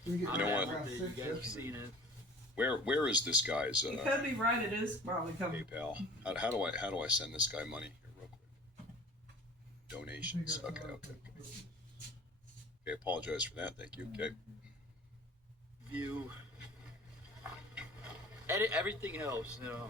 We get I'm know back what? around You 6 guys have yesterday. seen it. Where is this guy's You could be right, it is probably coming. PayPal? How do I send this guy money here real quick? Donations. Okay. Okay, apologize for that. Thank you. Okay. View. Everything helps, you know.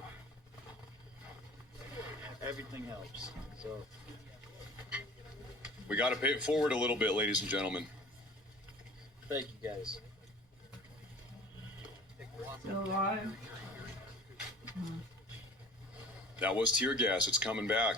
Everything helps. So We got to pay it forward a little bit, ladies and gentlemen. thank you guys. Still alive. That was tear gas. It's coming back.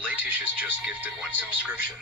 Blatitious just gifted 1 subscription.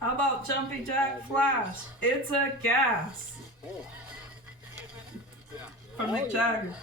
How about Jumpy Jack Flash? It's a gas. From Mick Jagger.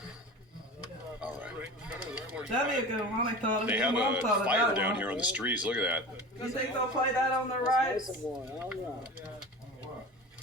All right. That'd be a good one. I thought They of have Mom a thought of fire that down one. here on the streets. Look at that. You think they'll play that on the right?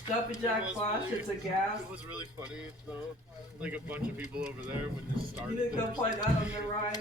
Jumpy Jack It was Flash, really- it's a gas. It was really funny though. Like a bunch of people over there when this started. You think they'll play that on the right?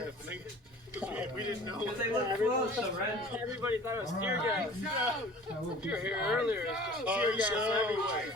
We didn't know. Because they look close, though, right? Everybody thought it was tear gas. No! You were here earlier. It's just tear gas everywhere.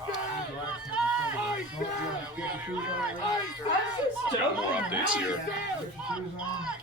Got more updates here.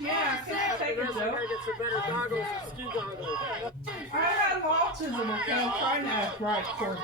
Yeah, can I take a joke? Get some better goggles and ski goggles. I have autism, okay? I'm trying to act right for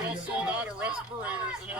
We all sold out of respirators and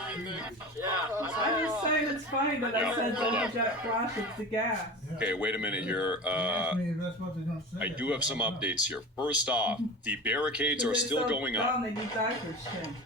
I'm just saying it's funny that I said double jet flashes to gas. Okay, wait a minute here. I do have some updates here. First off, the barricades are still going up. They need diapers changed.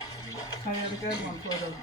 I got a good one for them.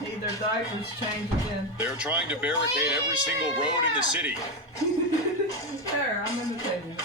They need their diapers changed again. They're trying to barricade every single road in the city. There, I'm imitating it.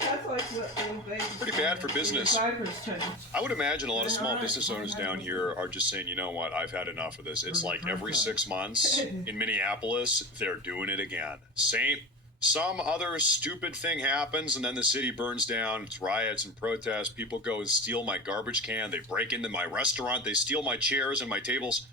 That's like what they Pretty bad for business. Diapers changed. I would imagine a lot of small business owners down here are just saying, you know what, I've had enough of this. It's like every 6 months in Minneapolis, they're doing it again. Some other stupid thing happens, and then the city burns down. It's riots and protests. People go and steal my garbage can. They break into my restaurant. They steal my chairs and my tables.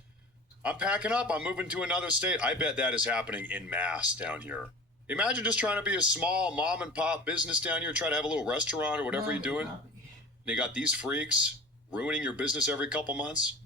I'm packing up. I'm moving to another state. I bet that is happening en masse down here. Imagine just trying to be a small mom and pop business down here, try to have a little restaurant or whatever you're doing. And you got these freaks ruining your business every couple months.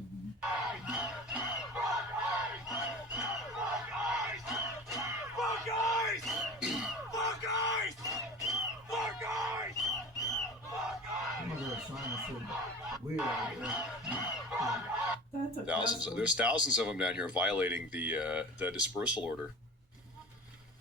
There's thousands of them down here violating the dispersal order.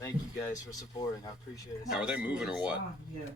Thank you guys for supporting. I appreciate it. Now, are they moving or what? Yeah.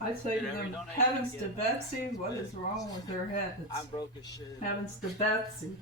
I say to them, heavens to Betsy, what is wrong with their heads? I'm broke as shit. Heavens to Betsy.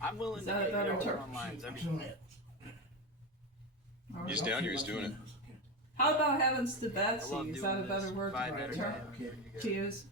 I'm willing to get your lines every minute. He's down here, he's doing it. How about heavens to Betsy? Is that a better word to use?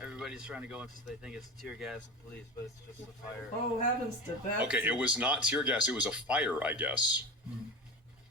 Everybody's trying to go into they think it's tear gas and police, but it's just a fire. Oh, heavens to Betsy. Okay, it was not tear gas, it was a fire, I guess.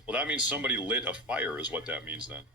Well, that means somebody lit a fire is what that means then.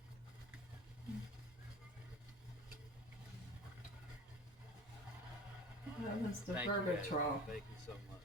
Heavens to Thank Purgatroll. Thank you so much.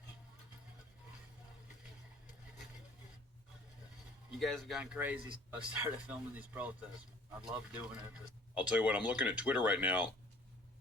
You guys have gone crazy. I started filming these protests. I love doing it. I'll tell you what, I'm looking at Twitter right now.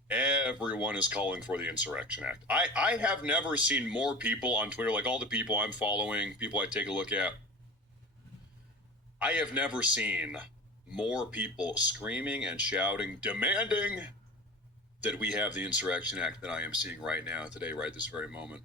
Everyone is calling for the Insurrection Act. I have never seen more people on Twitter, like all the people I'm following, people I take a look at. I have never seen more people screaming and shouting, demanding that we have the Insurrection Act than I am seeing right now, today, right this very moment.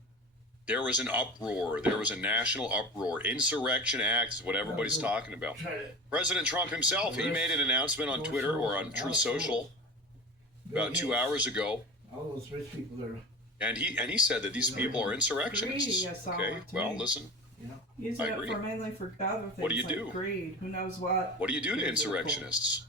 There was an uproar. There was a national uproar. Insurrection Act is what everybody's talking about. President Trump himself, he made an announcement on Twitter or on Truth Social about 2 hours ago. All those rich people there. And he said that these people are insurrectionists. Okay, well, listen. Using it for mainly for other things. What do you like do? Greed. Who knows what? What do you do to insurrectionists?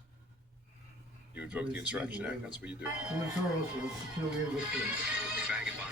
You invoke the Insurrection Act. That's what you do.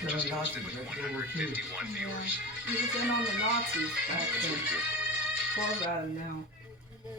Just hosted with 151 viewers. He was in on the Nazis back then. Before that and now.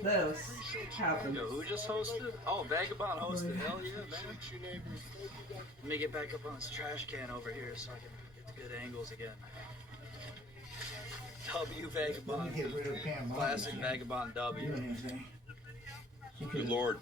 This happened. Yo, who just hosted? Oh, Vagabond hosted. Hell yeah, man. Let me get back up on this trash can over here so I can get the good angles again. W Vagabond. Classic Vagabond W. Good Lord.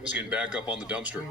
He's getting back up on the dumpster.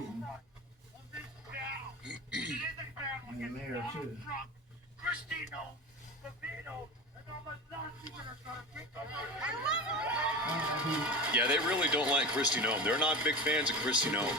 Yeah, they really don't like Kristi Noem. They're not big fans of Kristi Noem.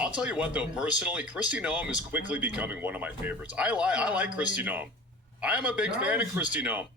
I'll tell you what, though, personally, Kristi Noem is quickly becoming one of my favorites. I like Kristi Noem. I am a big fan of Kristi Noem.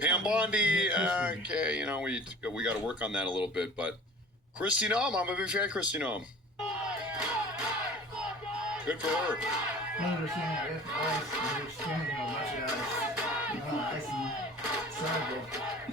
Pam Bondi, okay, you know, we got to work on that a little bit, but Kristi Noem, I'm a big fan of Kristi Noem. Good for her.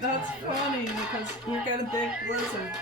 That's funny because we're getting a big blizzard.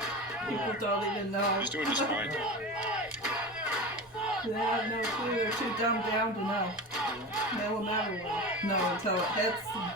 People don't even know. She's doing just fine. They have no clue. They're too dumbed down to know. They will never know until it hits them.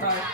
Right.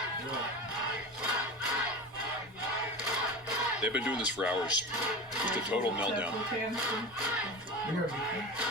They've been doing this for hours. Just a total meltdown.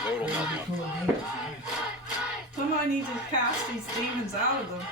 Total meltdown. Somebody needs to cast these demons out of them.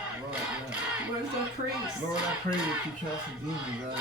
Where's the priest? Lord, I pray that you cast the demons out of them.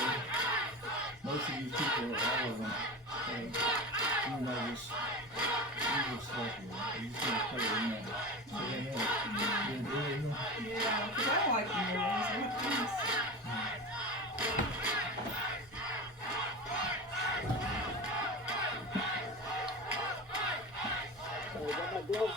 Most of these people, all of them, you know, this evil stuff. You just need to pray with them. So they know. Yeah, because I like the movies.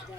People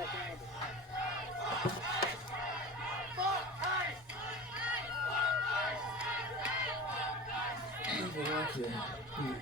like to eat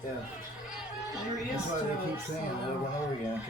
F. They're That's used why to they keep it, saying it so- over and over again,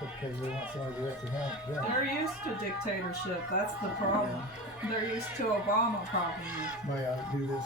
because they want somebody to direct the help. They're used to dictatorship. That's the problem. They're used to Obama, probably. Somebody ought to do this.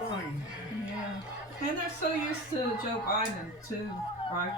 Fine. Yeah. And they're so used to Joe Biden, too, right?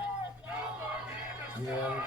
Yeah.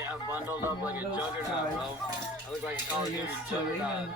Yeah, bundled up like a Those juggernaut, guys. bro. I look like a Call of They're Duty used to juggernaut. even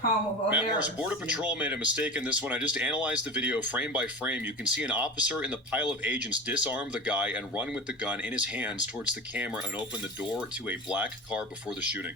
Kamala Matt Morris, Harris. Border Patrol made a mistake in this one. I just analyzed the video frame by frame. You can see an officer in the pile of agents disarm the guy and run with the gun in his hands towards the camera and open the door to a black car before the shooting.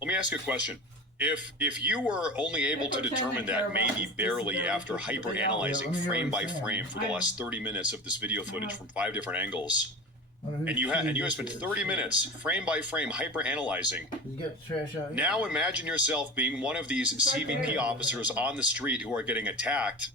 Let me ask you a question. If you were only able to determine that maybe barely after hyper-analyzing frame by frame for the last 30 minutes of this video footage from 5 different angles, and you have spent 30 minutes frame by frame hyper-analyzing. You get the trash out here. Now imagine yourself being one of these CBP officers on the street who are getting attacked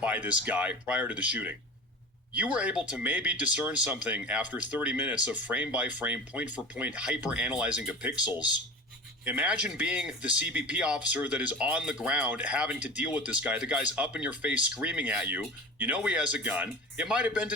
by this guy prior to the shooting. You were able to maybe discern something after 30 minutes of frame by frame, point for point hyper-analyzing the pixels. Imagine being the CBP officer that is on the ground having to deal with this guy. The guy's up in your face screaming at you. You know he has a gun. It might have been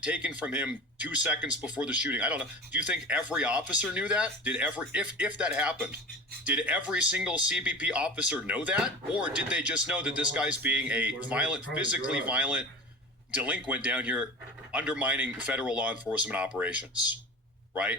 taken from him 2 seconds before the shooting. I don't know. Do you think every officer knew that? If that happened, did every single CBP officer know that? Or did they just know that this guy's being a physically violent delinquent down here undermining federal law enforcement operations, right?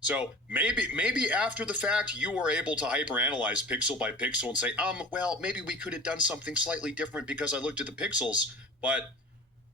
So maybe after the fact, you were able to hyperanalyze pixel by pixel and say, well, maybe we could have done something slightly different because I looked at the pixels, but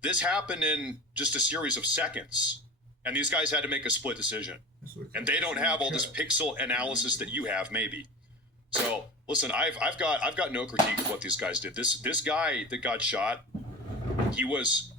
this happened in just a series of seconds, and these guys had to make a split decision, and they don't have all this pixel analysis that you have, maybe. So listen, I've got no critique of what these guys did. This guy that got shot, he was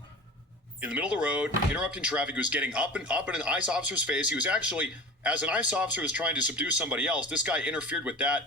in the middle of the road, interrupting traffic. He was getting up in an ICE officer's face. He was actually, as an ICE officer was trying to subdue somebody else, this guy interfered with that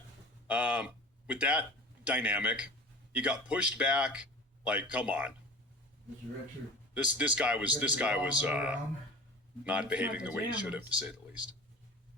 dynamic. He got pushed back. Like, come on. This guy was not behaving the way he should have, to say the least.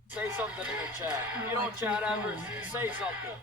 Say something in the chat. If you don't chat ever, say something.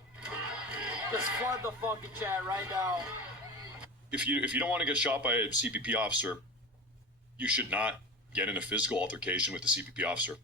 Just flood the fucking chat right now. If you don't want to get shot by a CBP officer, you should not get in a physical altercation with the CBP officer.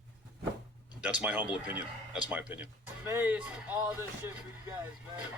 That's my humble opinion. That's my opinion. Amazed all this shit for you guys, man.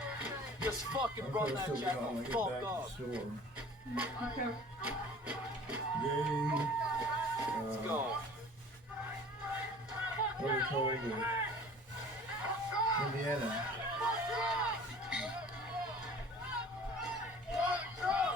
Just fucking run that chat the fuck up. Okay. Yay. Let's go. What do we call it? Indiana.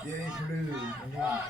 Yay, Purdue. Indiana.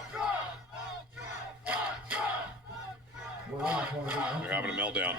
They're having a meltdown.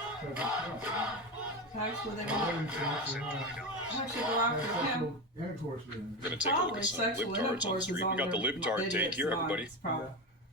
Actually, they won't actually go after him. We're going to take a look Probably at some sexual libtards on the intercourse street. is We on got the their libtard take idiots' here, everybody. minds, probably.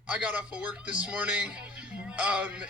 I got off of work this morning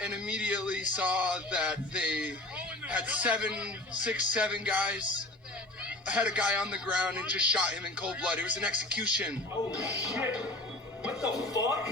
and immediately saw that they had seven guys. I had a guy on the ground and just shot him in cold blood. It was an execution. Oh shit! What the fuck?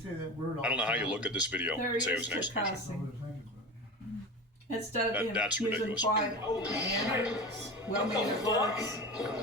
I don't know how you look at this video and say it was an execution. Instead of That's using ridiculous. quiet and well-meaning words,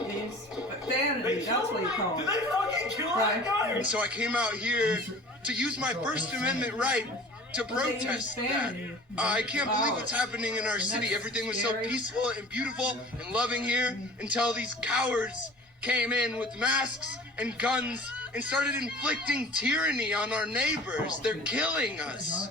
these vanity, that's what you call it. Did they fucking kill that guy? And so I came out here to use my First Amendment right to protest that. I can't believe what's happening in our city. Everything was so peaceful and beautiful and loving here until these cowards came in with masks and guns and started inflicting tyranny on our neighbors. They're killing us.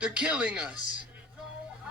They're killing us.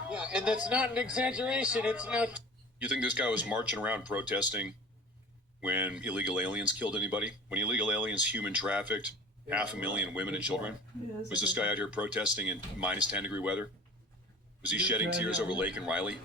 Yeah, and that's not an exaggeration. It's not. You think this guy was marching around protesting when illegal aliens killed anybody? When illegal aliens human trafficked 500,000 women and children? Was this guy out here protesting in minus 10-degree weather? Was he shedding tears over Lake and Riley?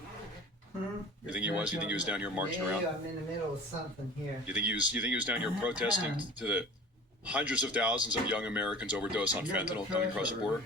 You think he was? You think he was down here marching around? I'm in the middle of something here. You think he was down here protesting to the hundreds of thousands of young Americans overdose on fentanyl coming across the border?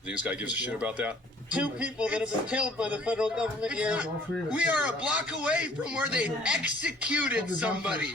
You think this guy gives a shit about that? 2 people that have been killed by the federal government here. We are a block away from where they executed somebody.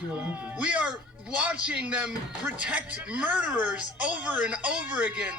We are watching them protect murderers over and over again.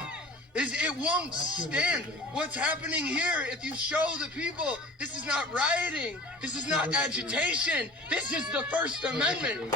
It won't stand. What's happening here, if you show the people, this is not rioting. This is not agitation. This is the First Amendment.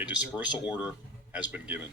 A dispersal order has been given.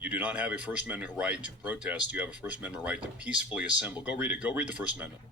You do not have a First Amendment right to protest. You have a First Amendment right to peacefully assemble. Go read it. Go read the First Amendment.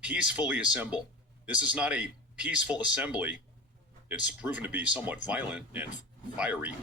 Peacefully assemble. This is not a peaceful assembly. It's proven to be somewhat violent and fiery.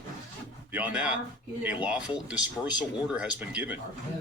Beyond that, a lawful dispersal order has been given.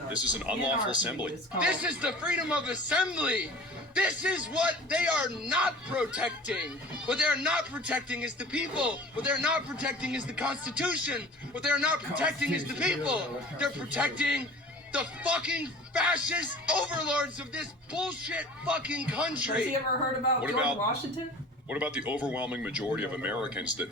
This is an unlawful assembly. This is the freedom of assembly. This is what they are not protecting. What they are not protecting is the people. What they're not protecting is the Constitution. What they're not protecting is the people. They're protecting the fucking fascist overlords of this bullshit fucking country. Has he ever heard about George Washington? What about the overwhelming majority of Americans that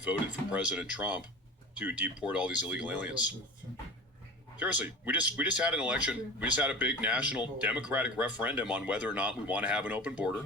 voted for President Trump to deport all these illegal aliens? Seriously, we just had an election. We just had a big national Democratic referendum on whether or not we want to have an open border,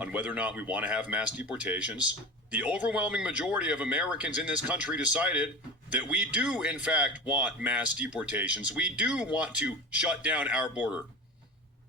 on whether or not we want to have mass deportations. The overwhelming majority of Americans in this country decided that we do, in fact, want mass deportations. We do want to shut down our border.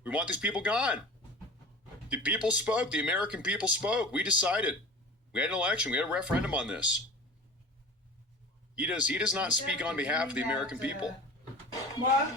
We want these people gone. The people spoke. The American people spoke. We decided. We had an election. We had a referendum on this. He does not speak on behalf of the American people. What?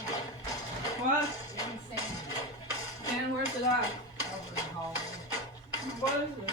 What? And where's it at? What is it?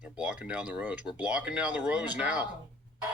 They're blocking down the roads. We're blocking down the roads now. Our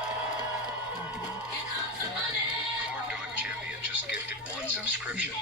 dog champion just gifted 1 subscription.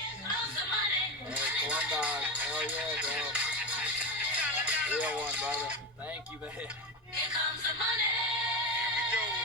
Corn dog. Hell yeah, bro. Real one, brother. Thank you, man. Here comes the money.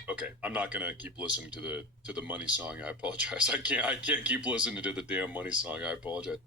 Okay, I'm not gonna keep listening to the money song. I apologize. I can't keep listening to the damn money song. I apologize.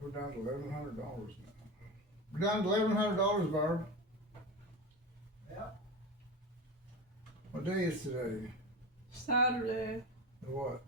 We're down to $1,100 now. We're down to $1,100, Barb. Yep. What day is today? Saturday. What?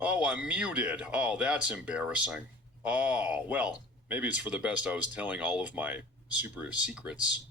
Oh, I'm muted. Oh, that's embarrassing. Oh, well, maybe it's for the best I was telling all of my super secrets.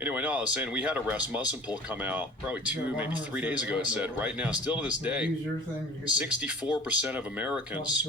Anyway, no, I was saying we had a Rasmussen poll come out probably 2, maybe 3 days ago. It said right now, still to this day, 64% of Americans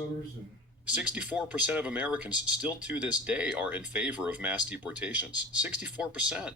64% of Americans still to this day are in favor of mass deportations. 64%.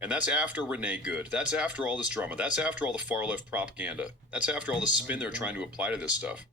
And that's after Renee Good. That's after all this drama. That's after all the far left propaganda. That's after all the spin they're trying to apply to this stuff.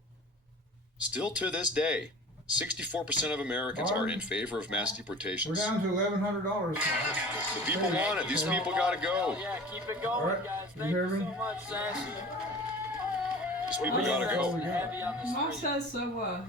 Still to this day, 64% of Americans are in favor of mass deportations. We're down to $1,100. The people want it. These people gotta go. Yeah, keep it going, guys. Thank you so much, Sassy. These people gotta go. Mom says so what?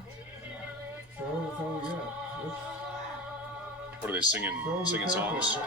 So that's all we got. What are they singing songs?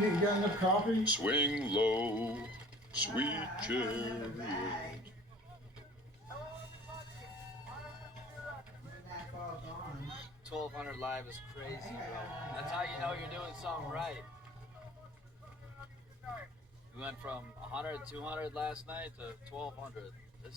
You got enough coffee? Swing low, sweet chariot. 1,200 live is crazy, bro. That's how you know you're doing something right. We went from 100, 200 last night to 1,200.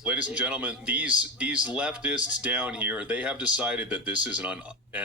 Ladies and gentlemen, these leftists down here, they have decided that this is an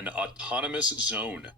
autonomous zone.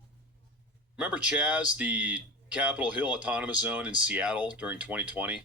Remember Chaz, the Capitol Hill Autonomous Zone in Seattle during 2020?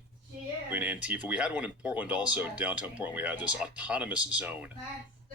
When Antifa, we had one in Portland also, downtown Portland. We had this autonomous zone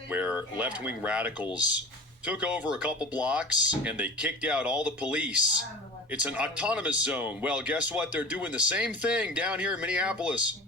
where left-wing radicals took over a couple blocks and they kicked out all the police. It's an autonomous zone. Well, guess what? They're doing the same thing down here in Minneapolis.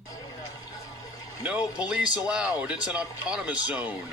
No police allowed. It's an autonomous zone.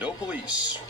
No police.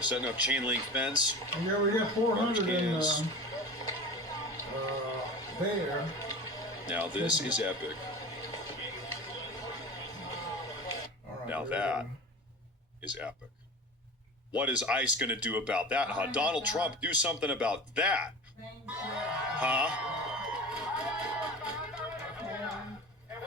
Setting up chain link fence. Yeah, we got 400 in there. Now this is epic. Now that is epic. What is ICE going to do about that, huh? Donald Trump, do something about that. Huh?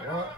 What?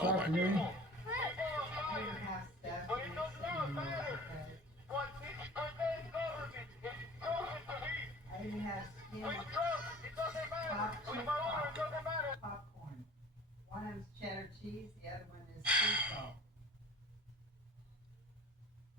Talk to me. I even have skin popcorn. One of them's cheddar cheese, the other one is sea salt.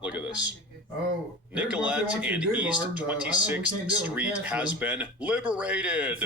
Look at this. Oh, Nicolette and East 26th Street has been liberated.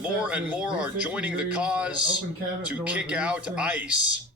More and more are joining the cause to kick out ICE.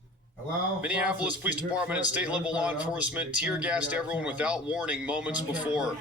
Minneapolis Police Department and state level law enforcement tear gassed everyone without warning moments before.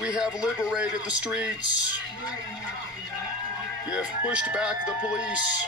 We have liberated the streets. We have pushed back the police.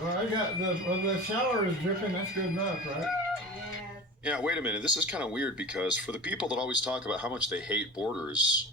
Well, I got the shower is dripping. That's good enough, right? Yeah, wait a minute. This is kind of weird because for the people that always talk about how much they hate borders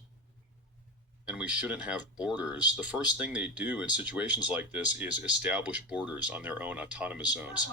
and we shouldn't have borders, the first thing they do in situations like this is establish borders on their own autonomous zones.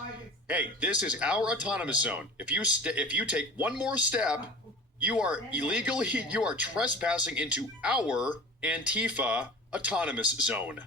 Hey, this is our autonomous zone. If you take one more step, you are illegally, you are trespassing into our Antifa autonomous zone.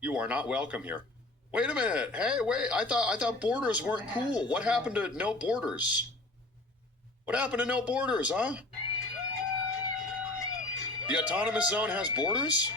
You are not welcome here. Wait a minute. Hey, wait. I thought borders weren't cool. What happened to no borders? What happened to no borders, huh? The autonomous zone has borders?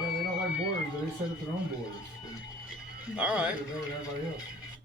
Yeah, they don't like borders, but they set up their own borders. All right.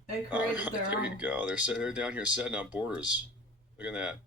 They created their there own. you go. They're down here setting up borders. Look at that.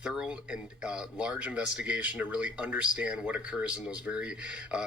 Thorough and large investigation to really understand what occurs in those very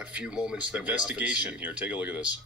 few moments that investigation we often see. Here, take a look at this.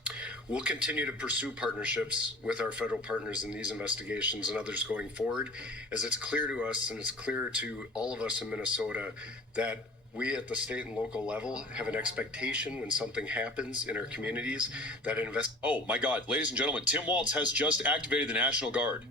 We'll continue to pursue partnerships with our federal partners in these investigations and others going forward, as it's clear to us and it's clear to all of us in Minnesota that we at the state and local level have an expectation when something happens in our communities that Oh my God, ladies and gentlemen, Tim Walz has just activated the National Guard.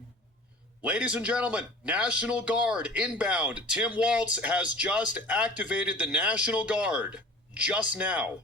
Ladies and gentlemen, National Guard inbound. Tim Walz has just activated the National Guard just now.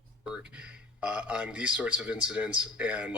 On these sorts of incidents and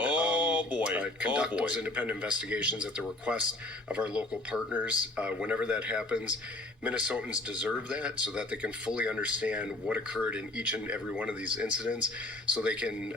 conduct those independent investigations at the request of our local partners. Whenever that happens, Minnesotans deserve that so that they can fully understand what occurred in each and every one of these incidents, so they can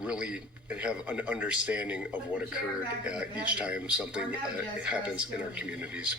really have an understanding of what occurred each time something happens in our communities.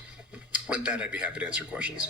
With that, I'd be happy to answer questions.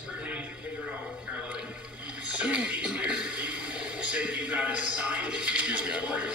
Said you got assigned Excuse me, I'm ready.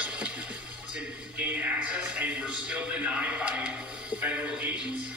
to gain access and were still denied by federal agents?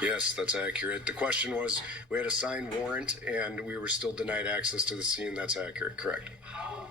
Yes, that's accurate. The question was, we had a signed warrant and we were still denied access to the scene. That's accurate, correct. How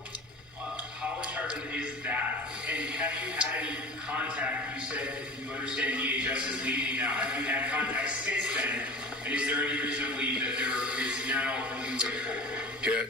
uncharted is that? And have you had any contact? You said you understand DHS is leading now. Have you had contact since then? And is there any reason to believe that there is now a new way forward? Yeah,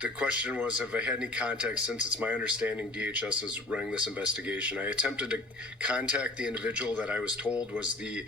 the question was, have I had any contact since it's my understanding DHS is running this investigation? I attempted to contact the individual that I was told was the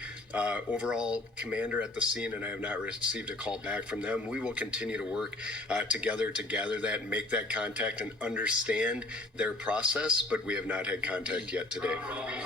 overall commander at the scene, and I have not received a call back from them. We will continue to work together to gather that and make that contact and understand their process, but we have not had contact yet today. How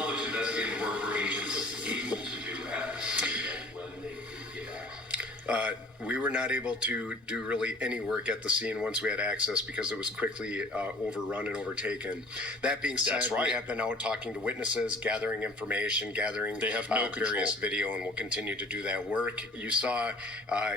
much investigative work were agents able to do at the scene when they did get access? We were not able to do really any work at the scene once we had access because it was quickly overrun and overtaken. That being said, we have been out talking to witnesses, gathering information, gathering various video, and we'll continue to do that work. You saw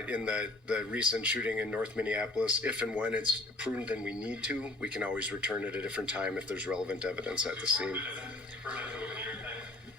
in the recent shooting in North Minneapolis, if and when it's prudent and we need to, we can always return at a different time if there's relevant evidence at the scene.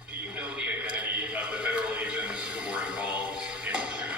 Do you know the identity of the federal agents who were involved in the shooting?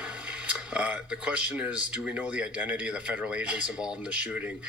The question is, do we know the identity of the federal agents involved in the shooting?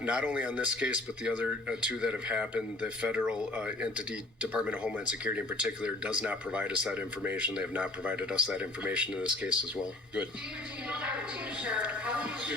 Not only on this case, but the other two that have happened, the federal entity, Department of Homeland Security in particular, does not provide us that information. They have not provided us that information in this case as well. Good.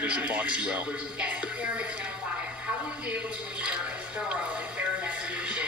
They should box you out. Yes, Aaron at Channel 5. How will you be able to ensure a thorough and fair investigation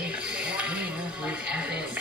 if they weren't able to collect evidence?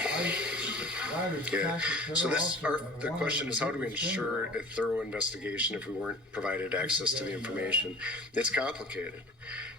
Yeah. So the question is, how do we ensure a thorough investigation if we weren't provided access to the information? It's complicated.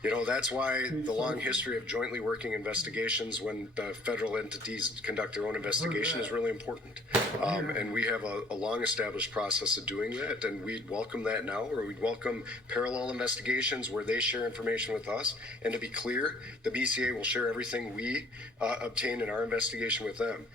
You know, that's why the long history of jointly working investigations when the federal entities conduct their own investigation is really important. And we have a long established process of doing that, and we'd welcome that now, or we'd welcome parallel investigations where they share information with us. And to be clear, the BCA will share everything we obtain in our investigation with them.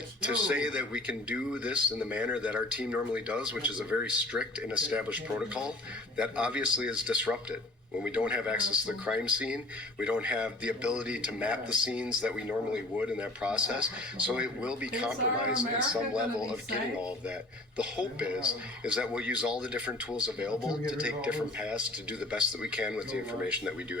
To say that we can do this in the manner that our team normally does, which is a very strict and established protocol, that obviously is disrupted. When we don't have access to the crime scene, we don't have the ability to map the scenes that we normally would in that process. So it will be compromised in some level of getting all of that. The hope is that we'll use all the different tools available to take different paths to do the best that we can with the information that we do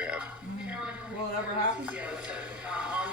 have. Will it ever happen? On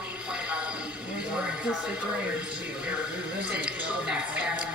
the point about Just a dream. you said you took that step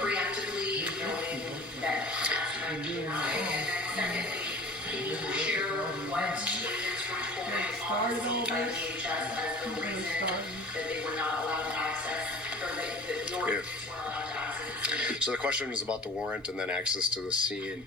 preemptively, knowing that that's might be denied, and then secondly, can you share what agents were told on the scene by DHS as the reason that they were not allowed access, or that your agents weren't allowed to access the scene? So the question was about the warrant and then access to the scene.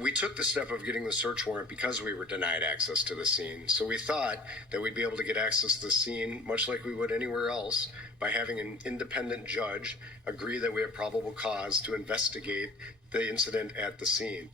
We took the step of getting the search warrant because we were denied access to the scene. So we thought that we'd be able to get access to the scene, much like we would anywhere else, by having an independent judge agree that we have probable cause to investigate the incident at the scene.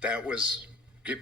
That was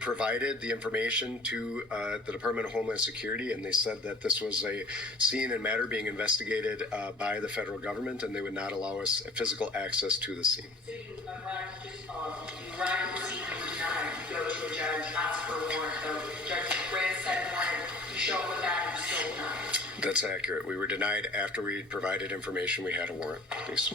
provided the information to the Department of Homeland Security, and they said that this was a scene and matter being investigated by the federal government, and they would not allow us physical access to the scene. So you arrived at the scene, you were denied, you go to a judge, ask for a warrant, the judge grants said warrant, you show up with that, and you're still denied. That's accurate. We were denied after we provided information we had a warrant. Please.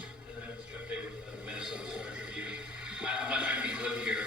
I'm not trying to be glib here.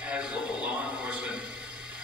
Has local law enforcement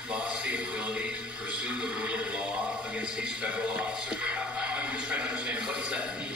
lost the ability to pursue the rule of law against these federal officers? I'm just trying to understand, what does that mean?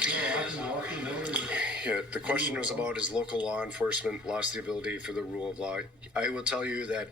Yeah, the question was about, has local law enforcement lost the ability for the rule of law? I will tell you that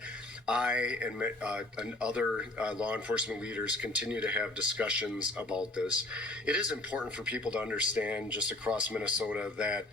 I and other law enforcement leaders continue to have discussions about this. It is important for people to understand just across Minnesota that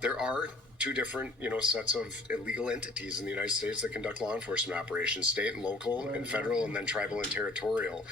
there are two different, sets of illegal entities in the United States that conduct law enforcement operations, state and local and federal, and then tribal and territorial.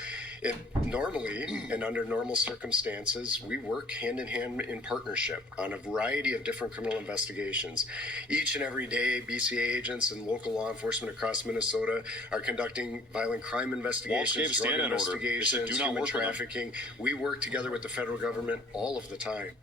Normally, and under normal circumstances, we work hand in hand in partnership on a variety of different criminal investigations. Each and every day, BCA agents and local law enforcement across Minnesota are conducting violent crime investigations, drug investigations, human trafficking. We work together with the federal government all of the time.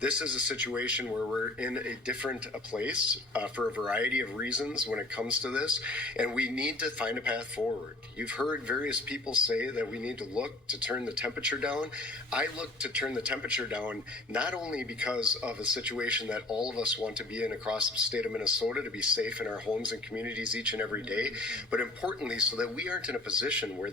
This is a situation where we're in a different place for a variety of reasons when it comes to this, and we need to find a path forward. You've heard various people say that we need to look to turn the temperature down. I look to turn the temperature down not only because of a situation that all of us want to be in across the state of Minnesota, to be safe in our homes and communities each and every day, but importantly so that we aren't in a position where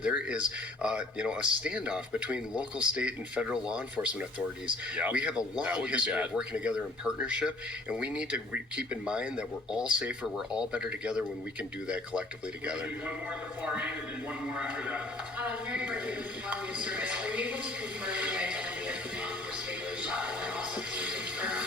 there is a standoff between local, state, and federal law enforcement authorities. Yep. We have a long history of working together in partnership, and we need to keep in mind that we're all safer, we're all better together when we can do that collectively together. One more at the far end and then one more after that. Mary Murphy with the Department of Service, are you able to confirm the identity of the man who was fatally shot, and then also can you confirm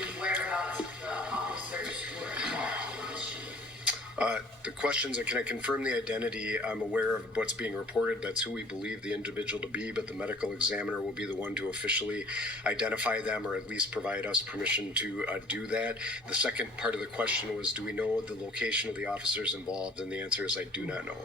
the whereabouts of the officers who were involved in this shooting? The questions are, can I confirm the identity? I'm aware of what's being reported. That's who we believe the individual to be, but the medical examiner will be the one to officially identify them, or at least provide us permission to do that. The second part of the question was, do we know the location of the officers involved? And the answer is, I do not know.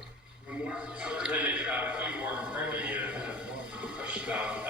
One more. Superintendent, a few more from a question about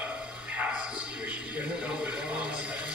past situations you guys dealt with.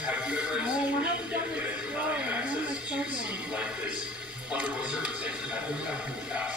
Have you ever had a situation where you guys denied access to see like this? Under what circumstances have you happened in the past?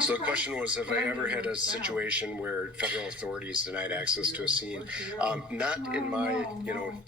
So the question was, have I ever had a situation where federal authorities denied access to a scene? Not in my,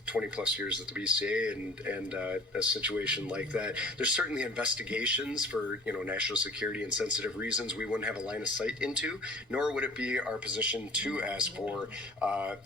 20 plus years at the BCA and a situation like that. There's certainly investigations for, national security and sensitive reasons we wouldn't have a line of sight into, nor would it be our position to ask for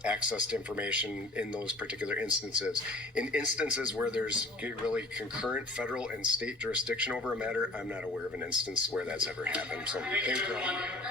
access to information in those particular instances. In instances where there's really concurrent federal and state jurisdiction over a matter, I'm not aware of an instance where that's ever happened. So, thank you.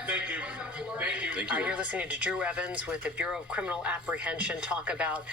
Thank you. Thank you. You're listening to Drew Evans with the Bureau of Criminal Apprehension talk about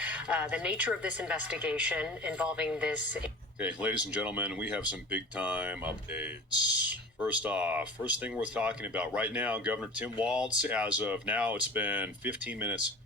the nature of this investigation involving this. Okay, ladies and gentlemen, we have some big time updates. First off, first thing worth talking about right now, Governor Tim Walz, as of now, it's been 15 minutes.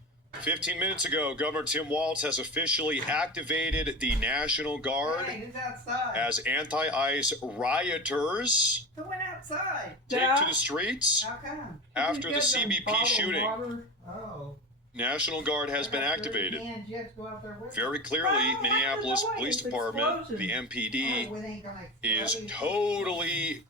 15 minutes ago, Governor Tim Walz has officially activated the National Guard Hey, who's outside? as anti-ICE rioters Who went outside? take to the streets How come? after the CBP shooting. Oh. National Guard has been activated. And just go out there with Very clearly, Minneapolis Police Department, the MPD, is totally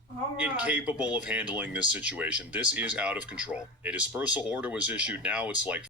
incapable of handling this situation. This is out of control. A dispersal order was issued. Now it's like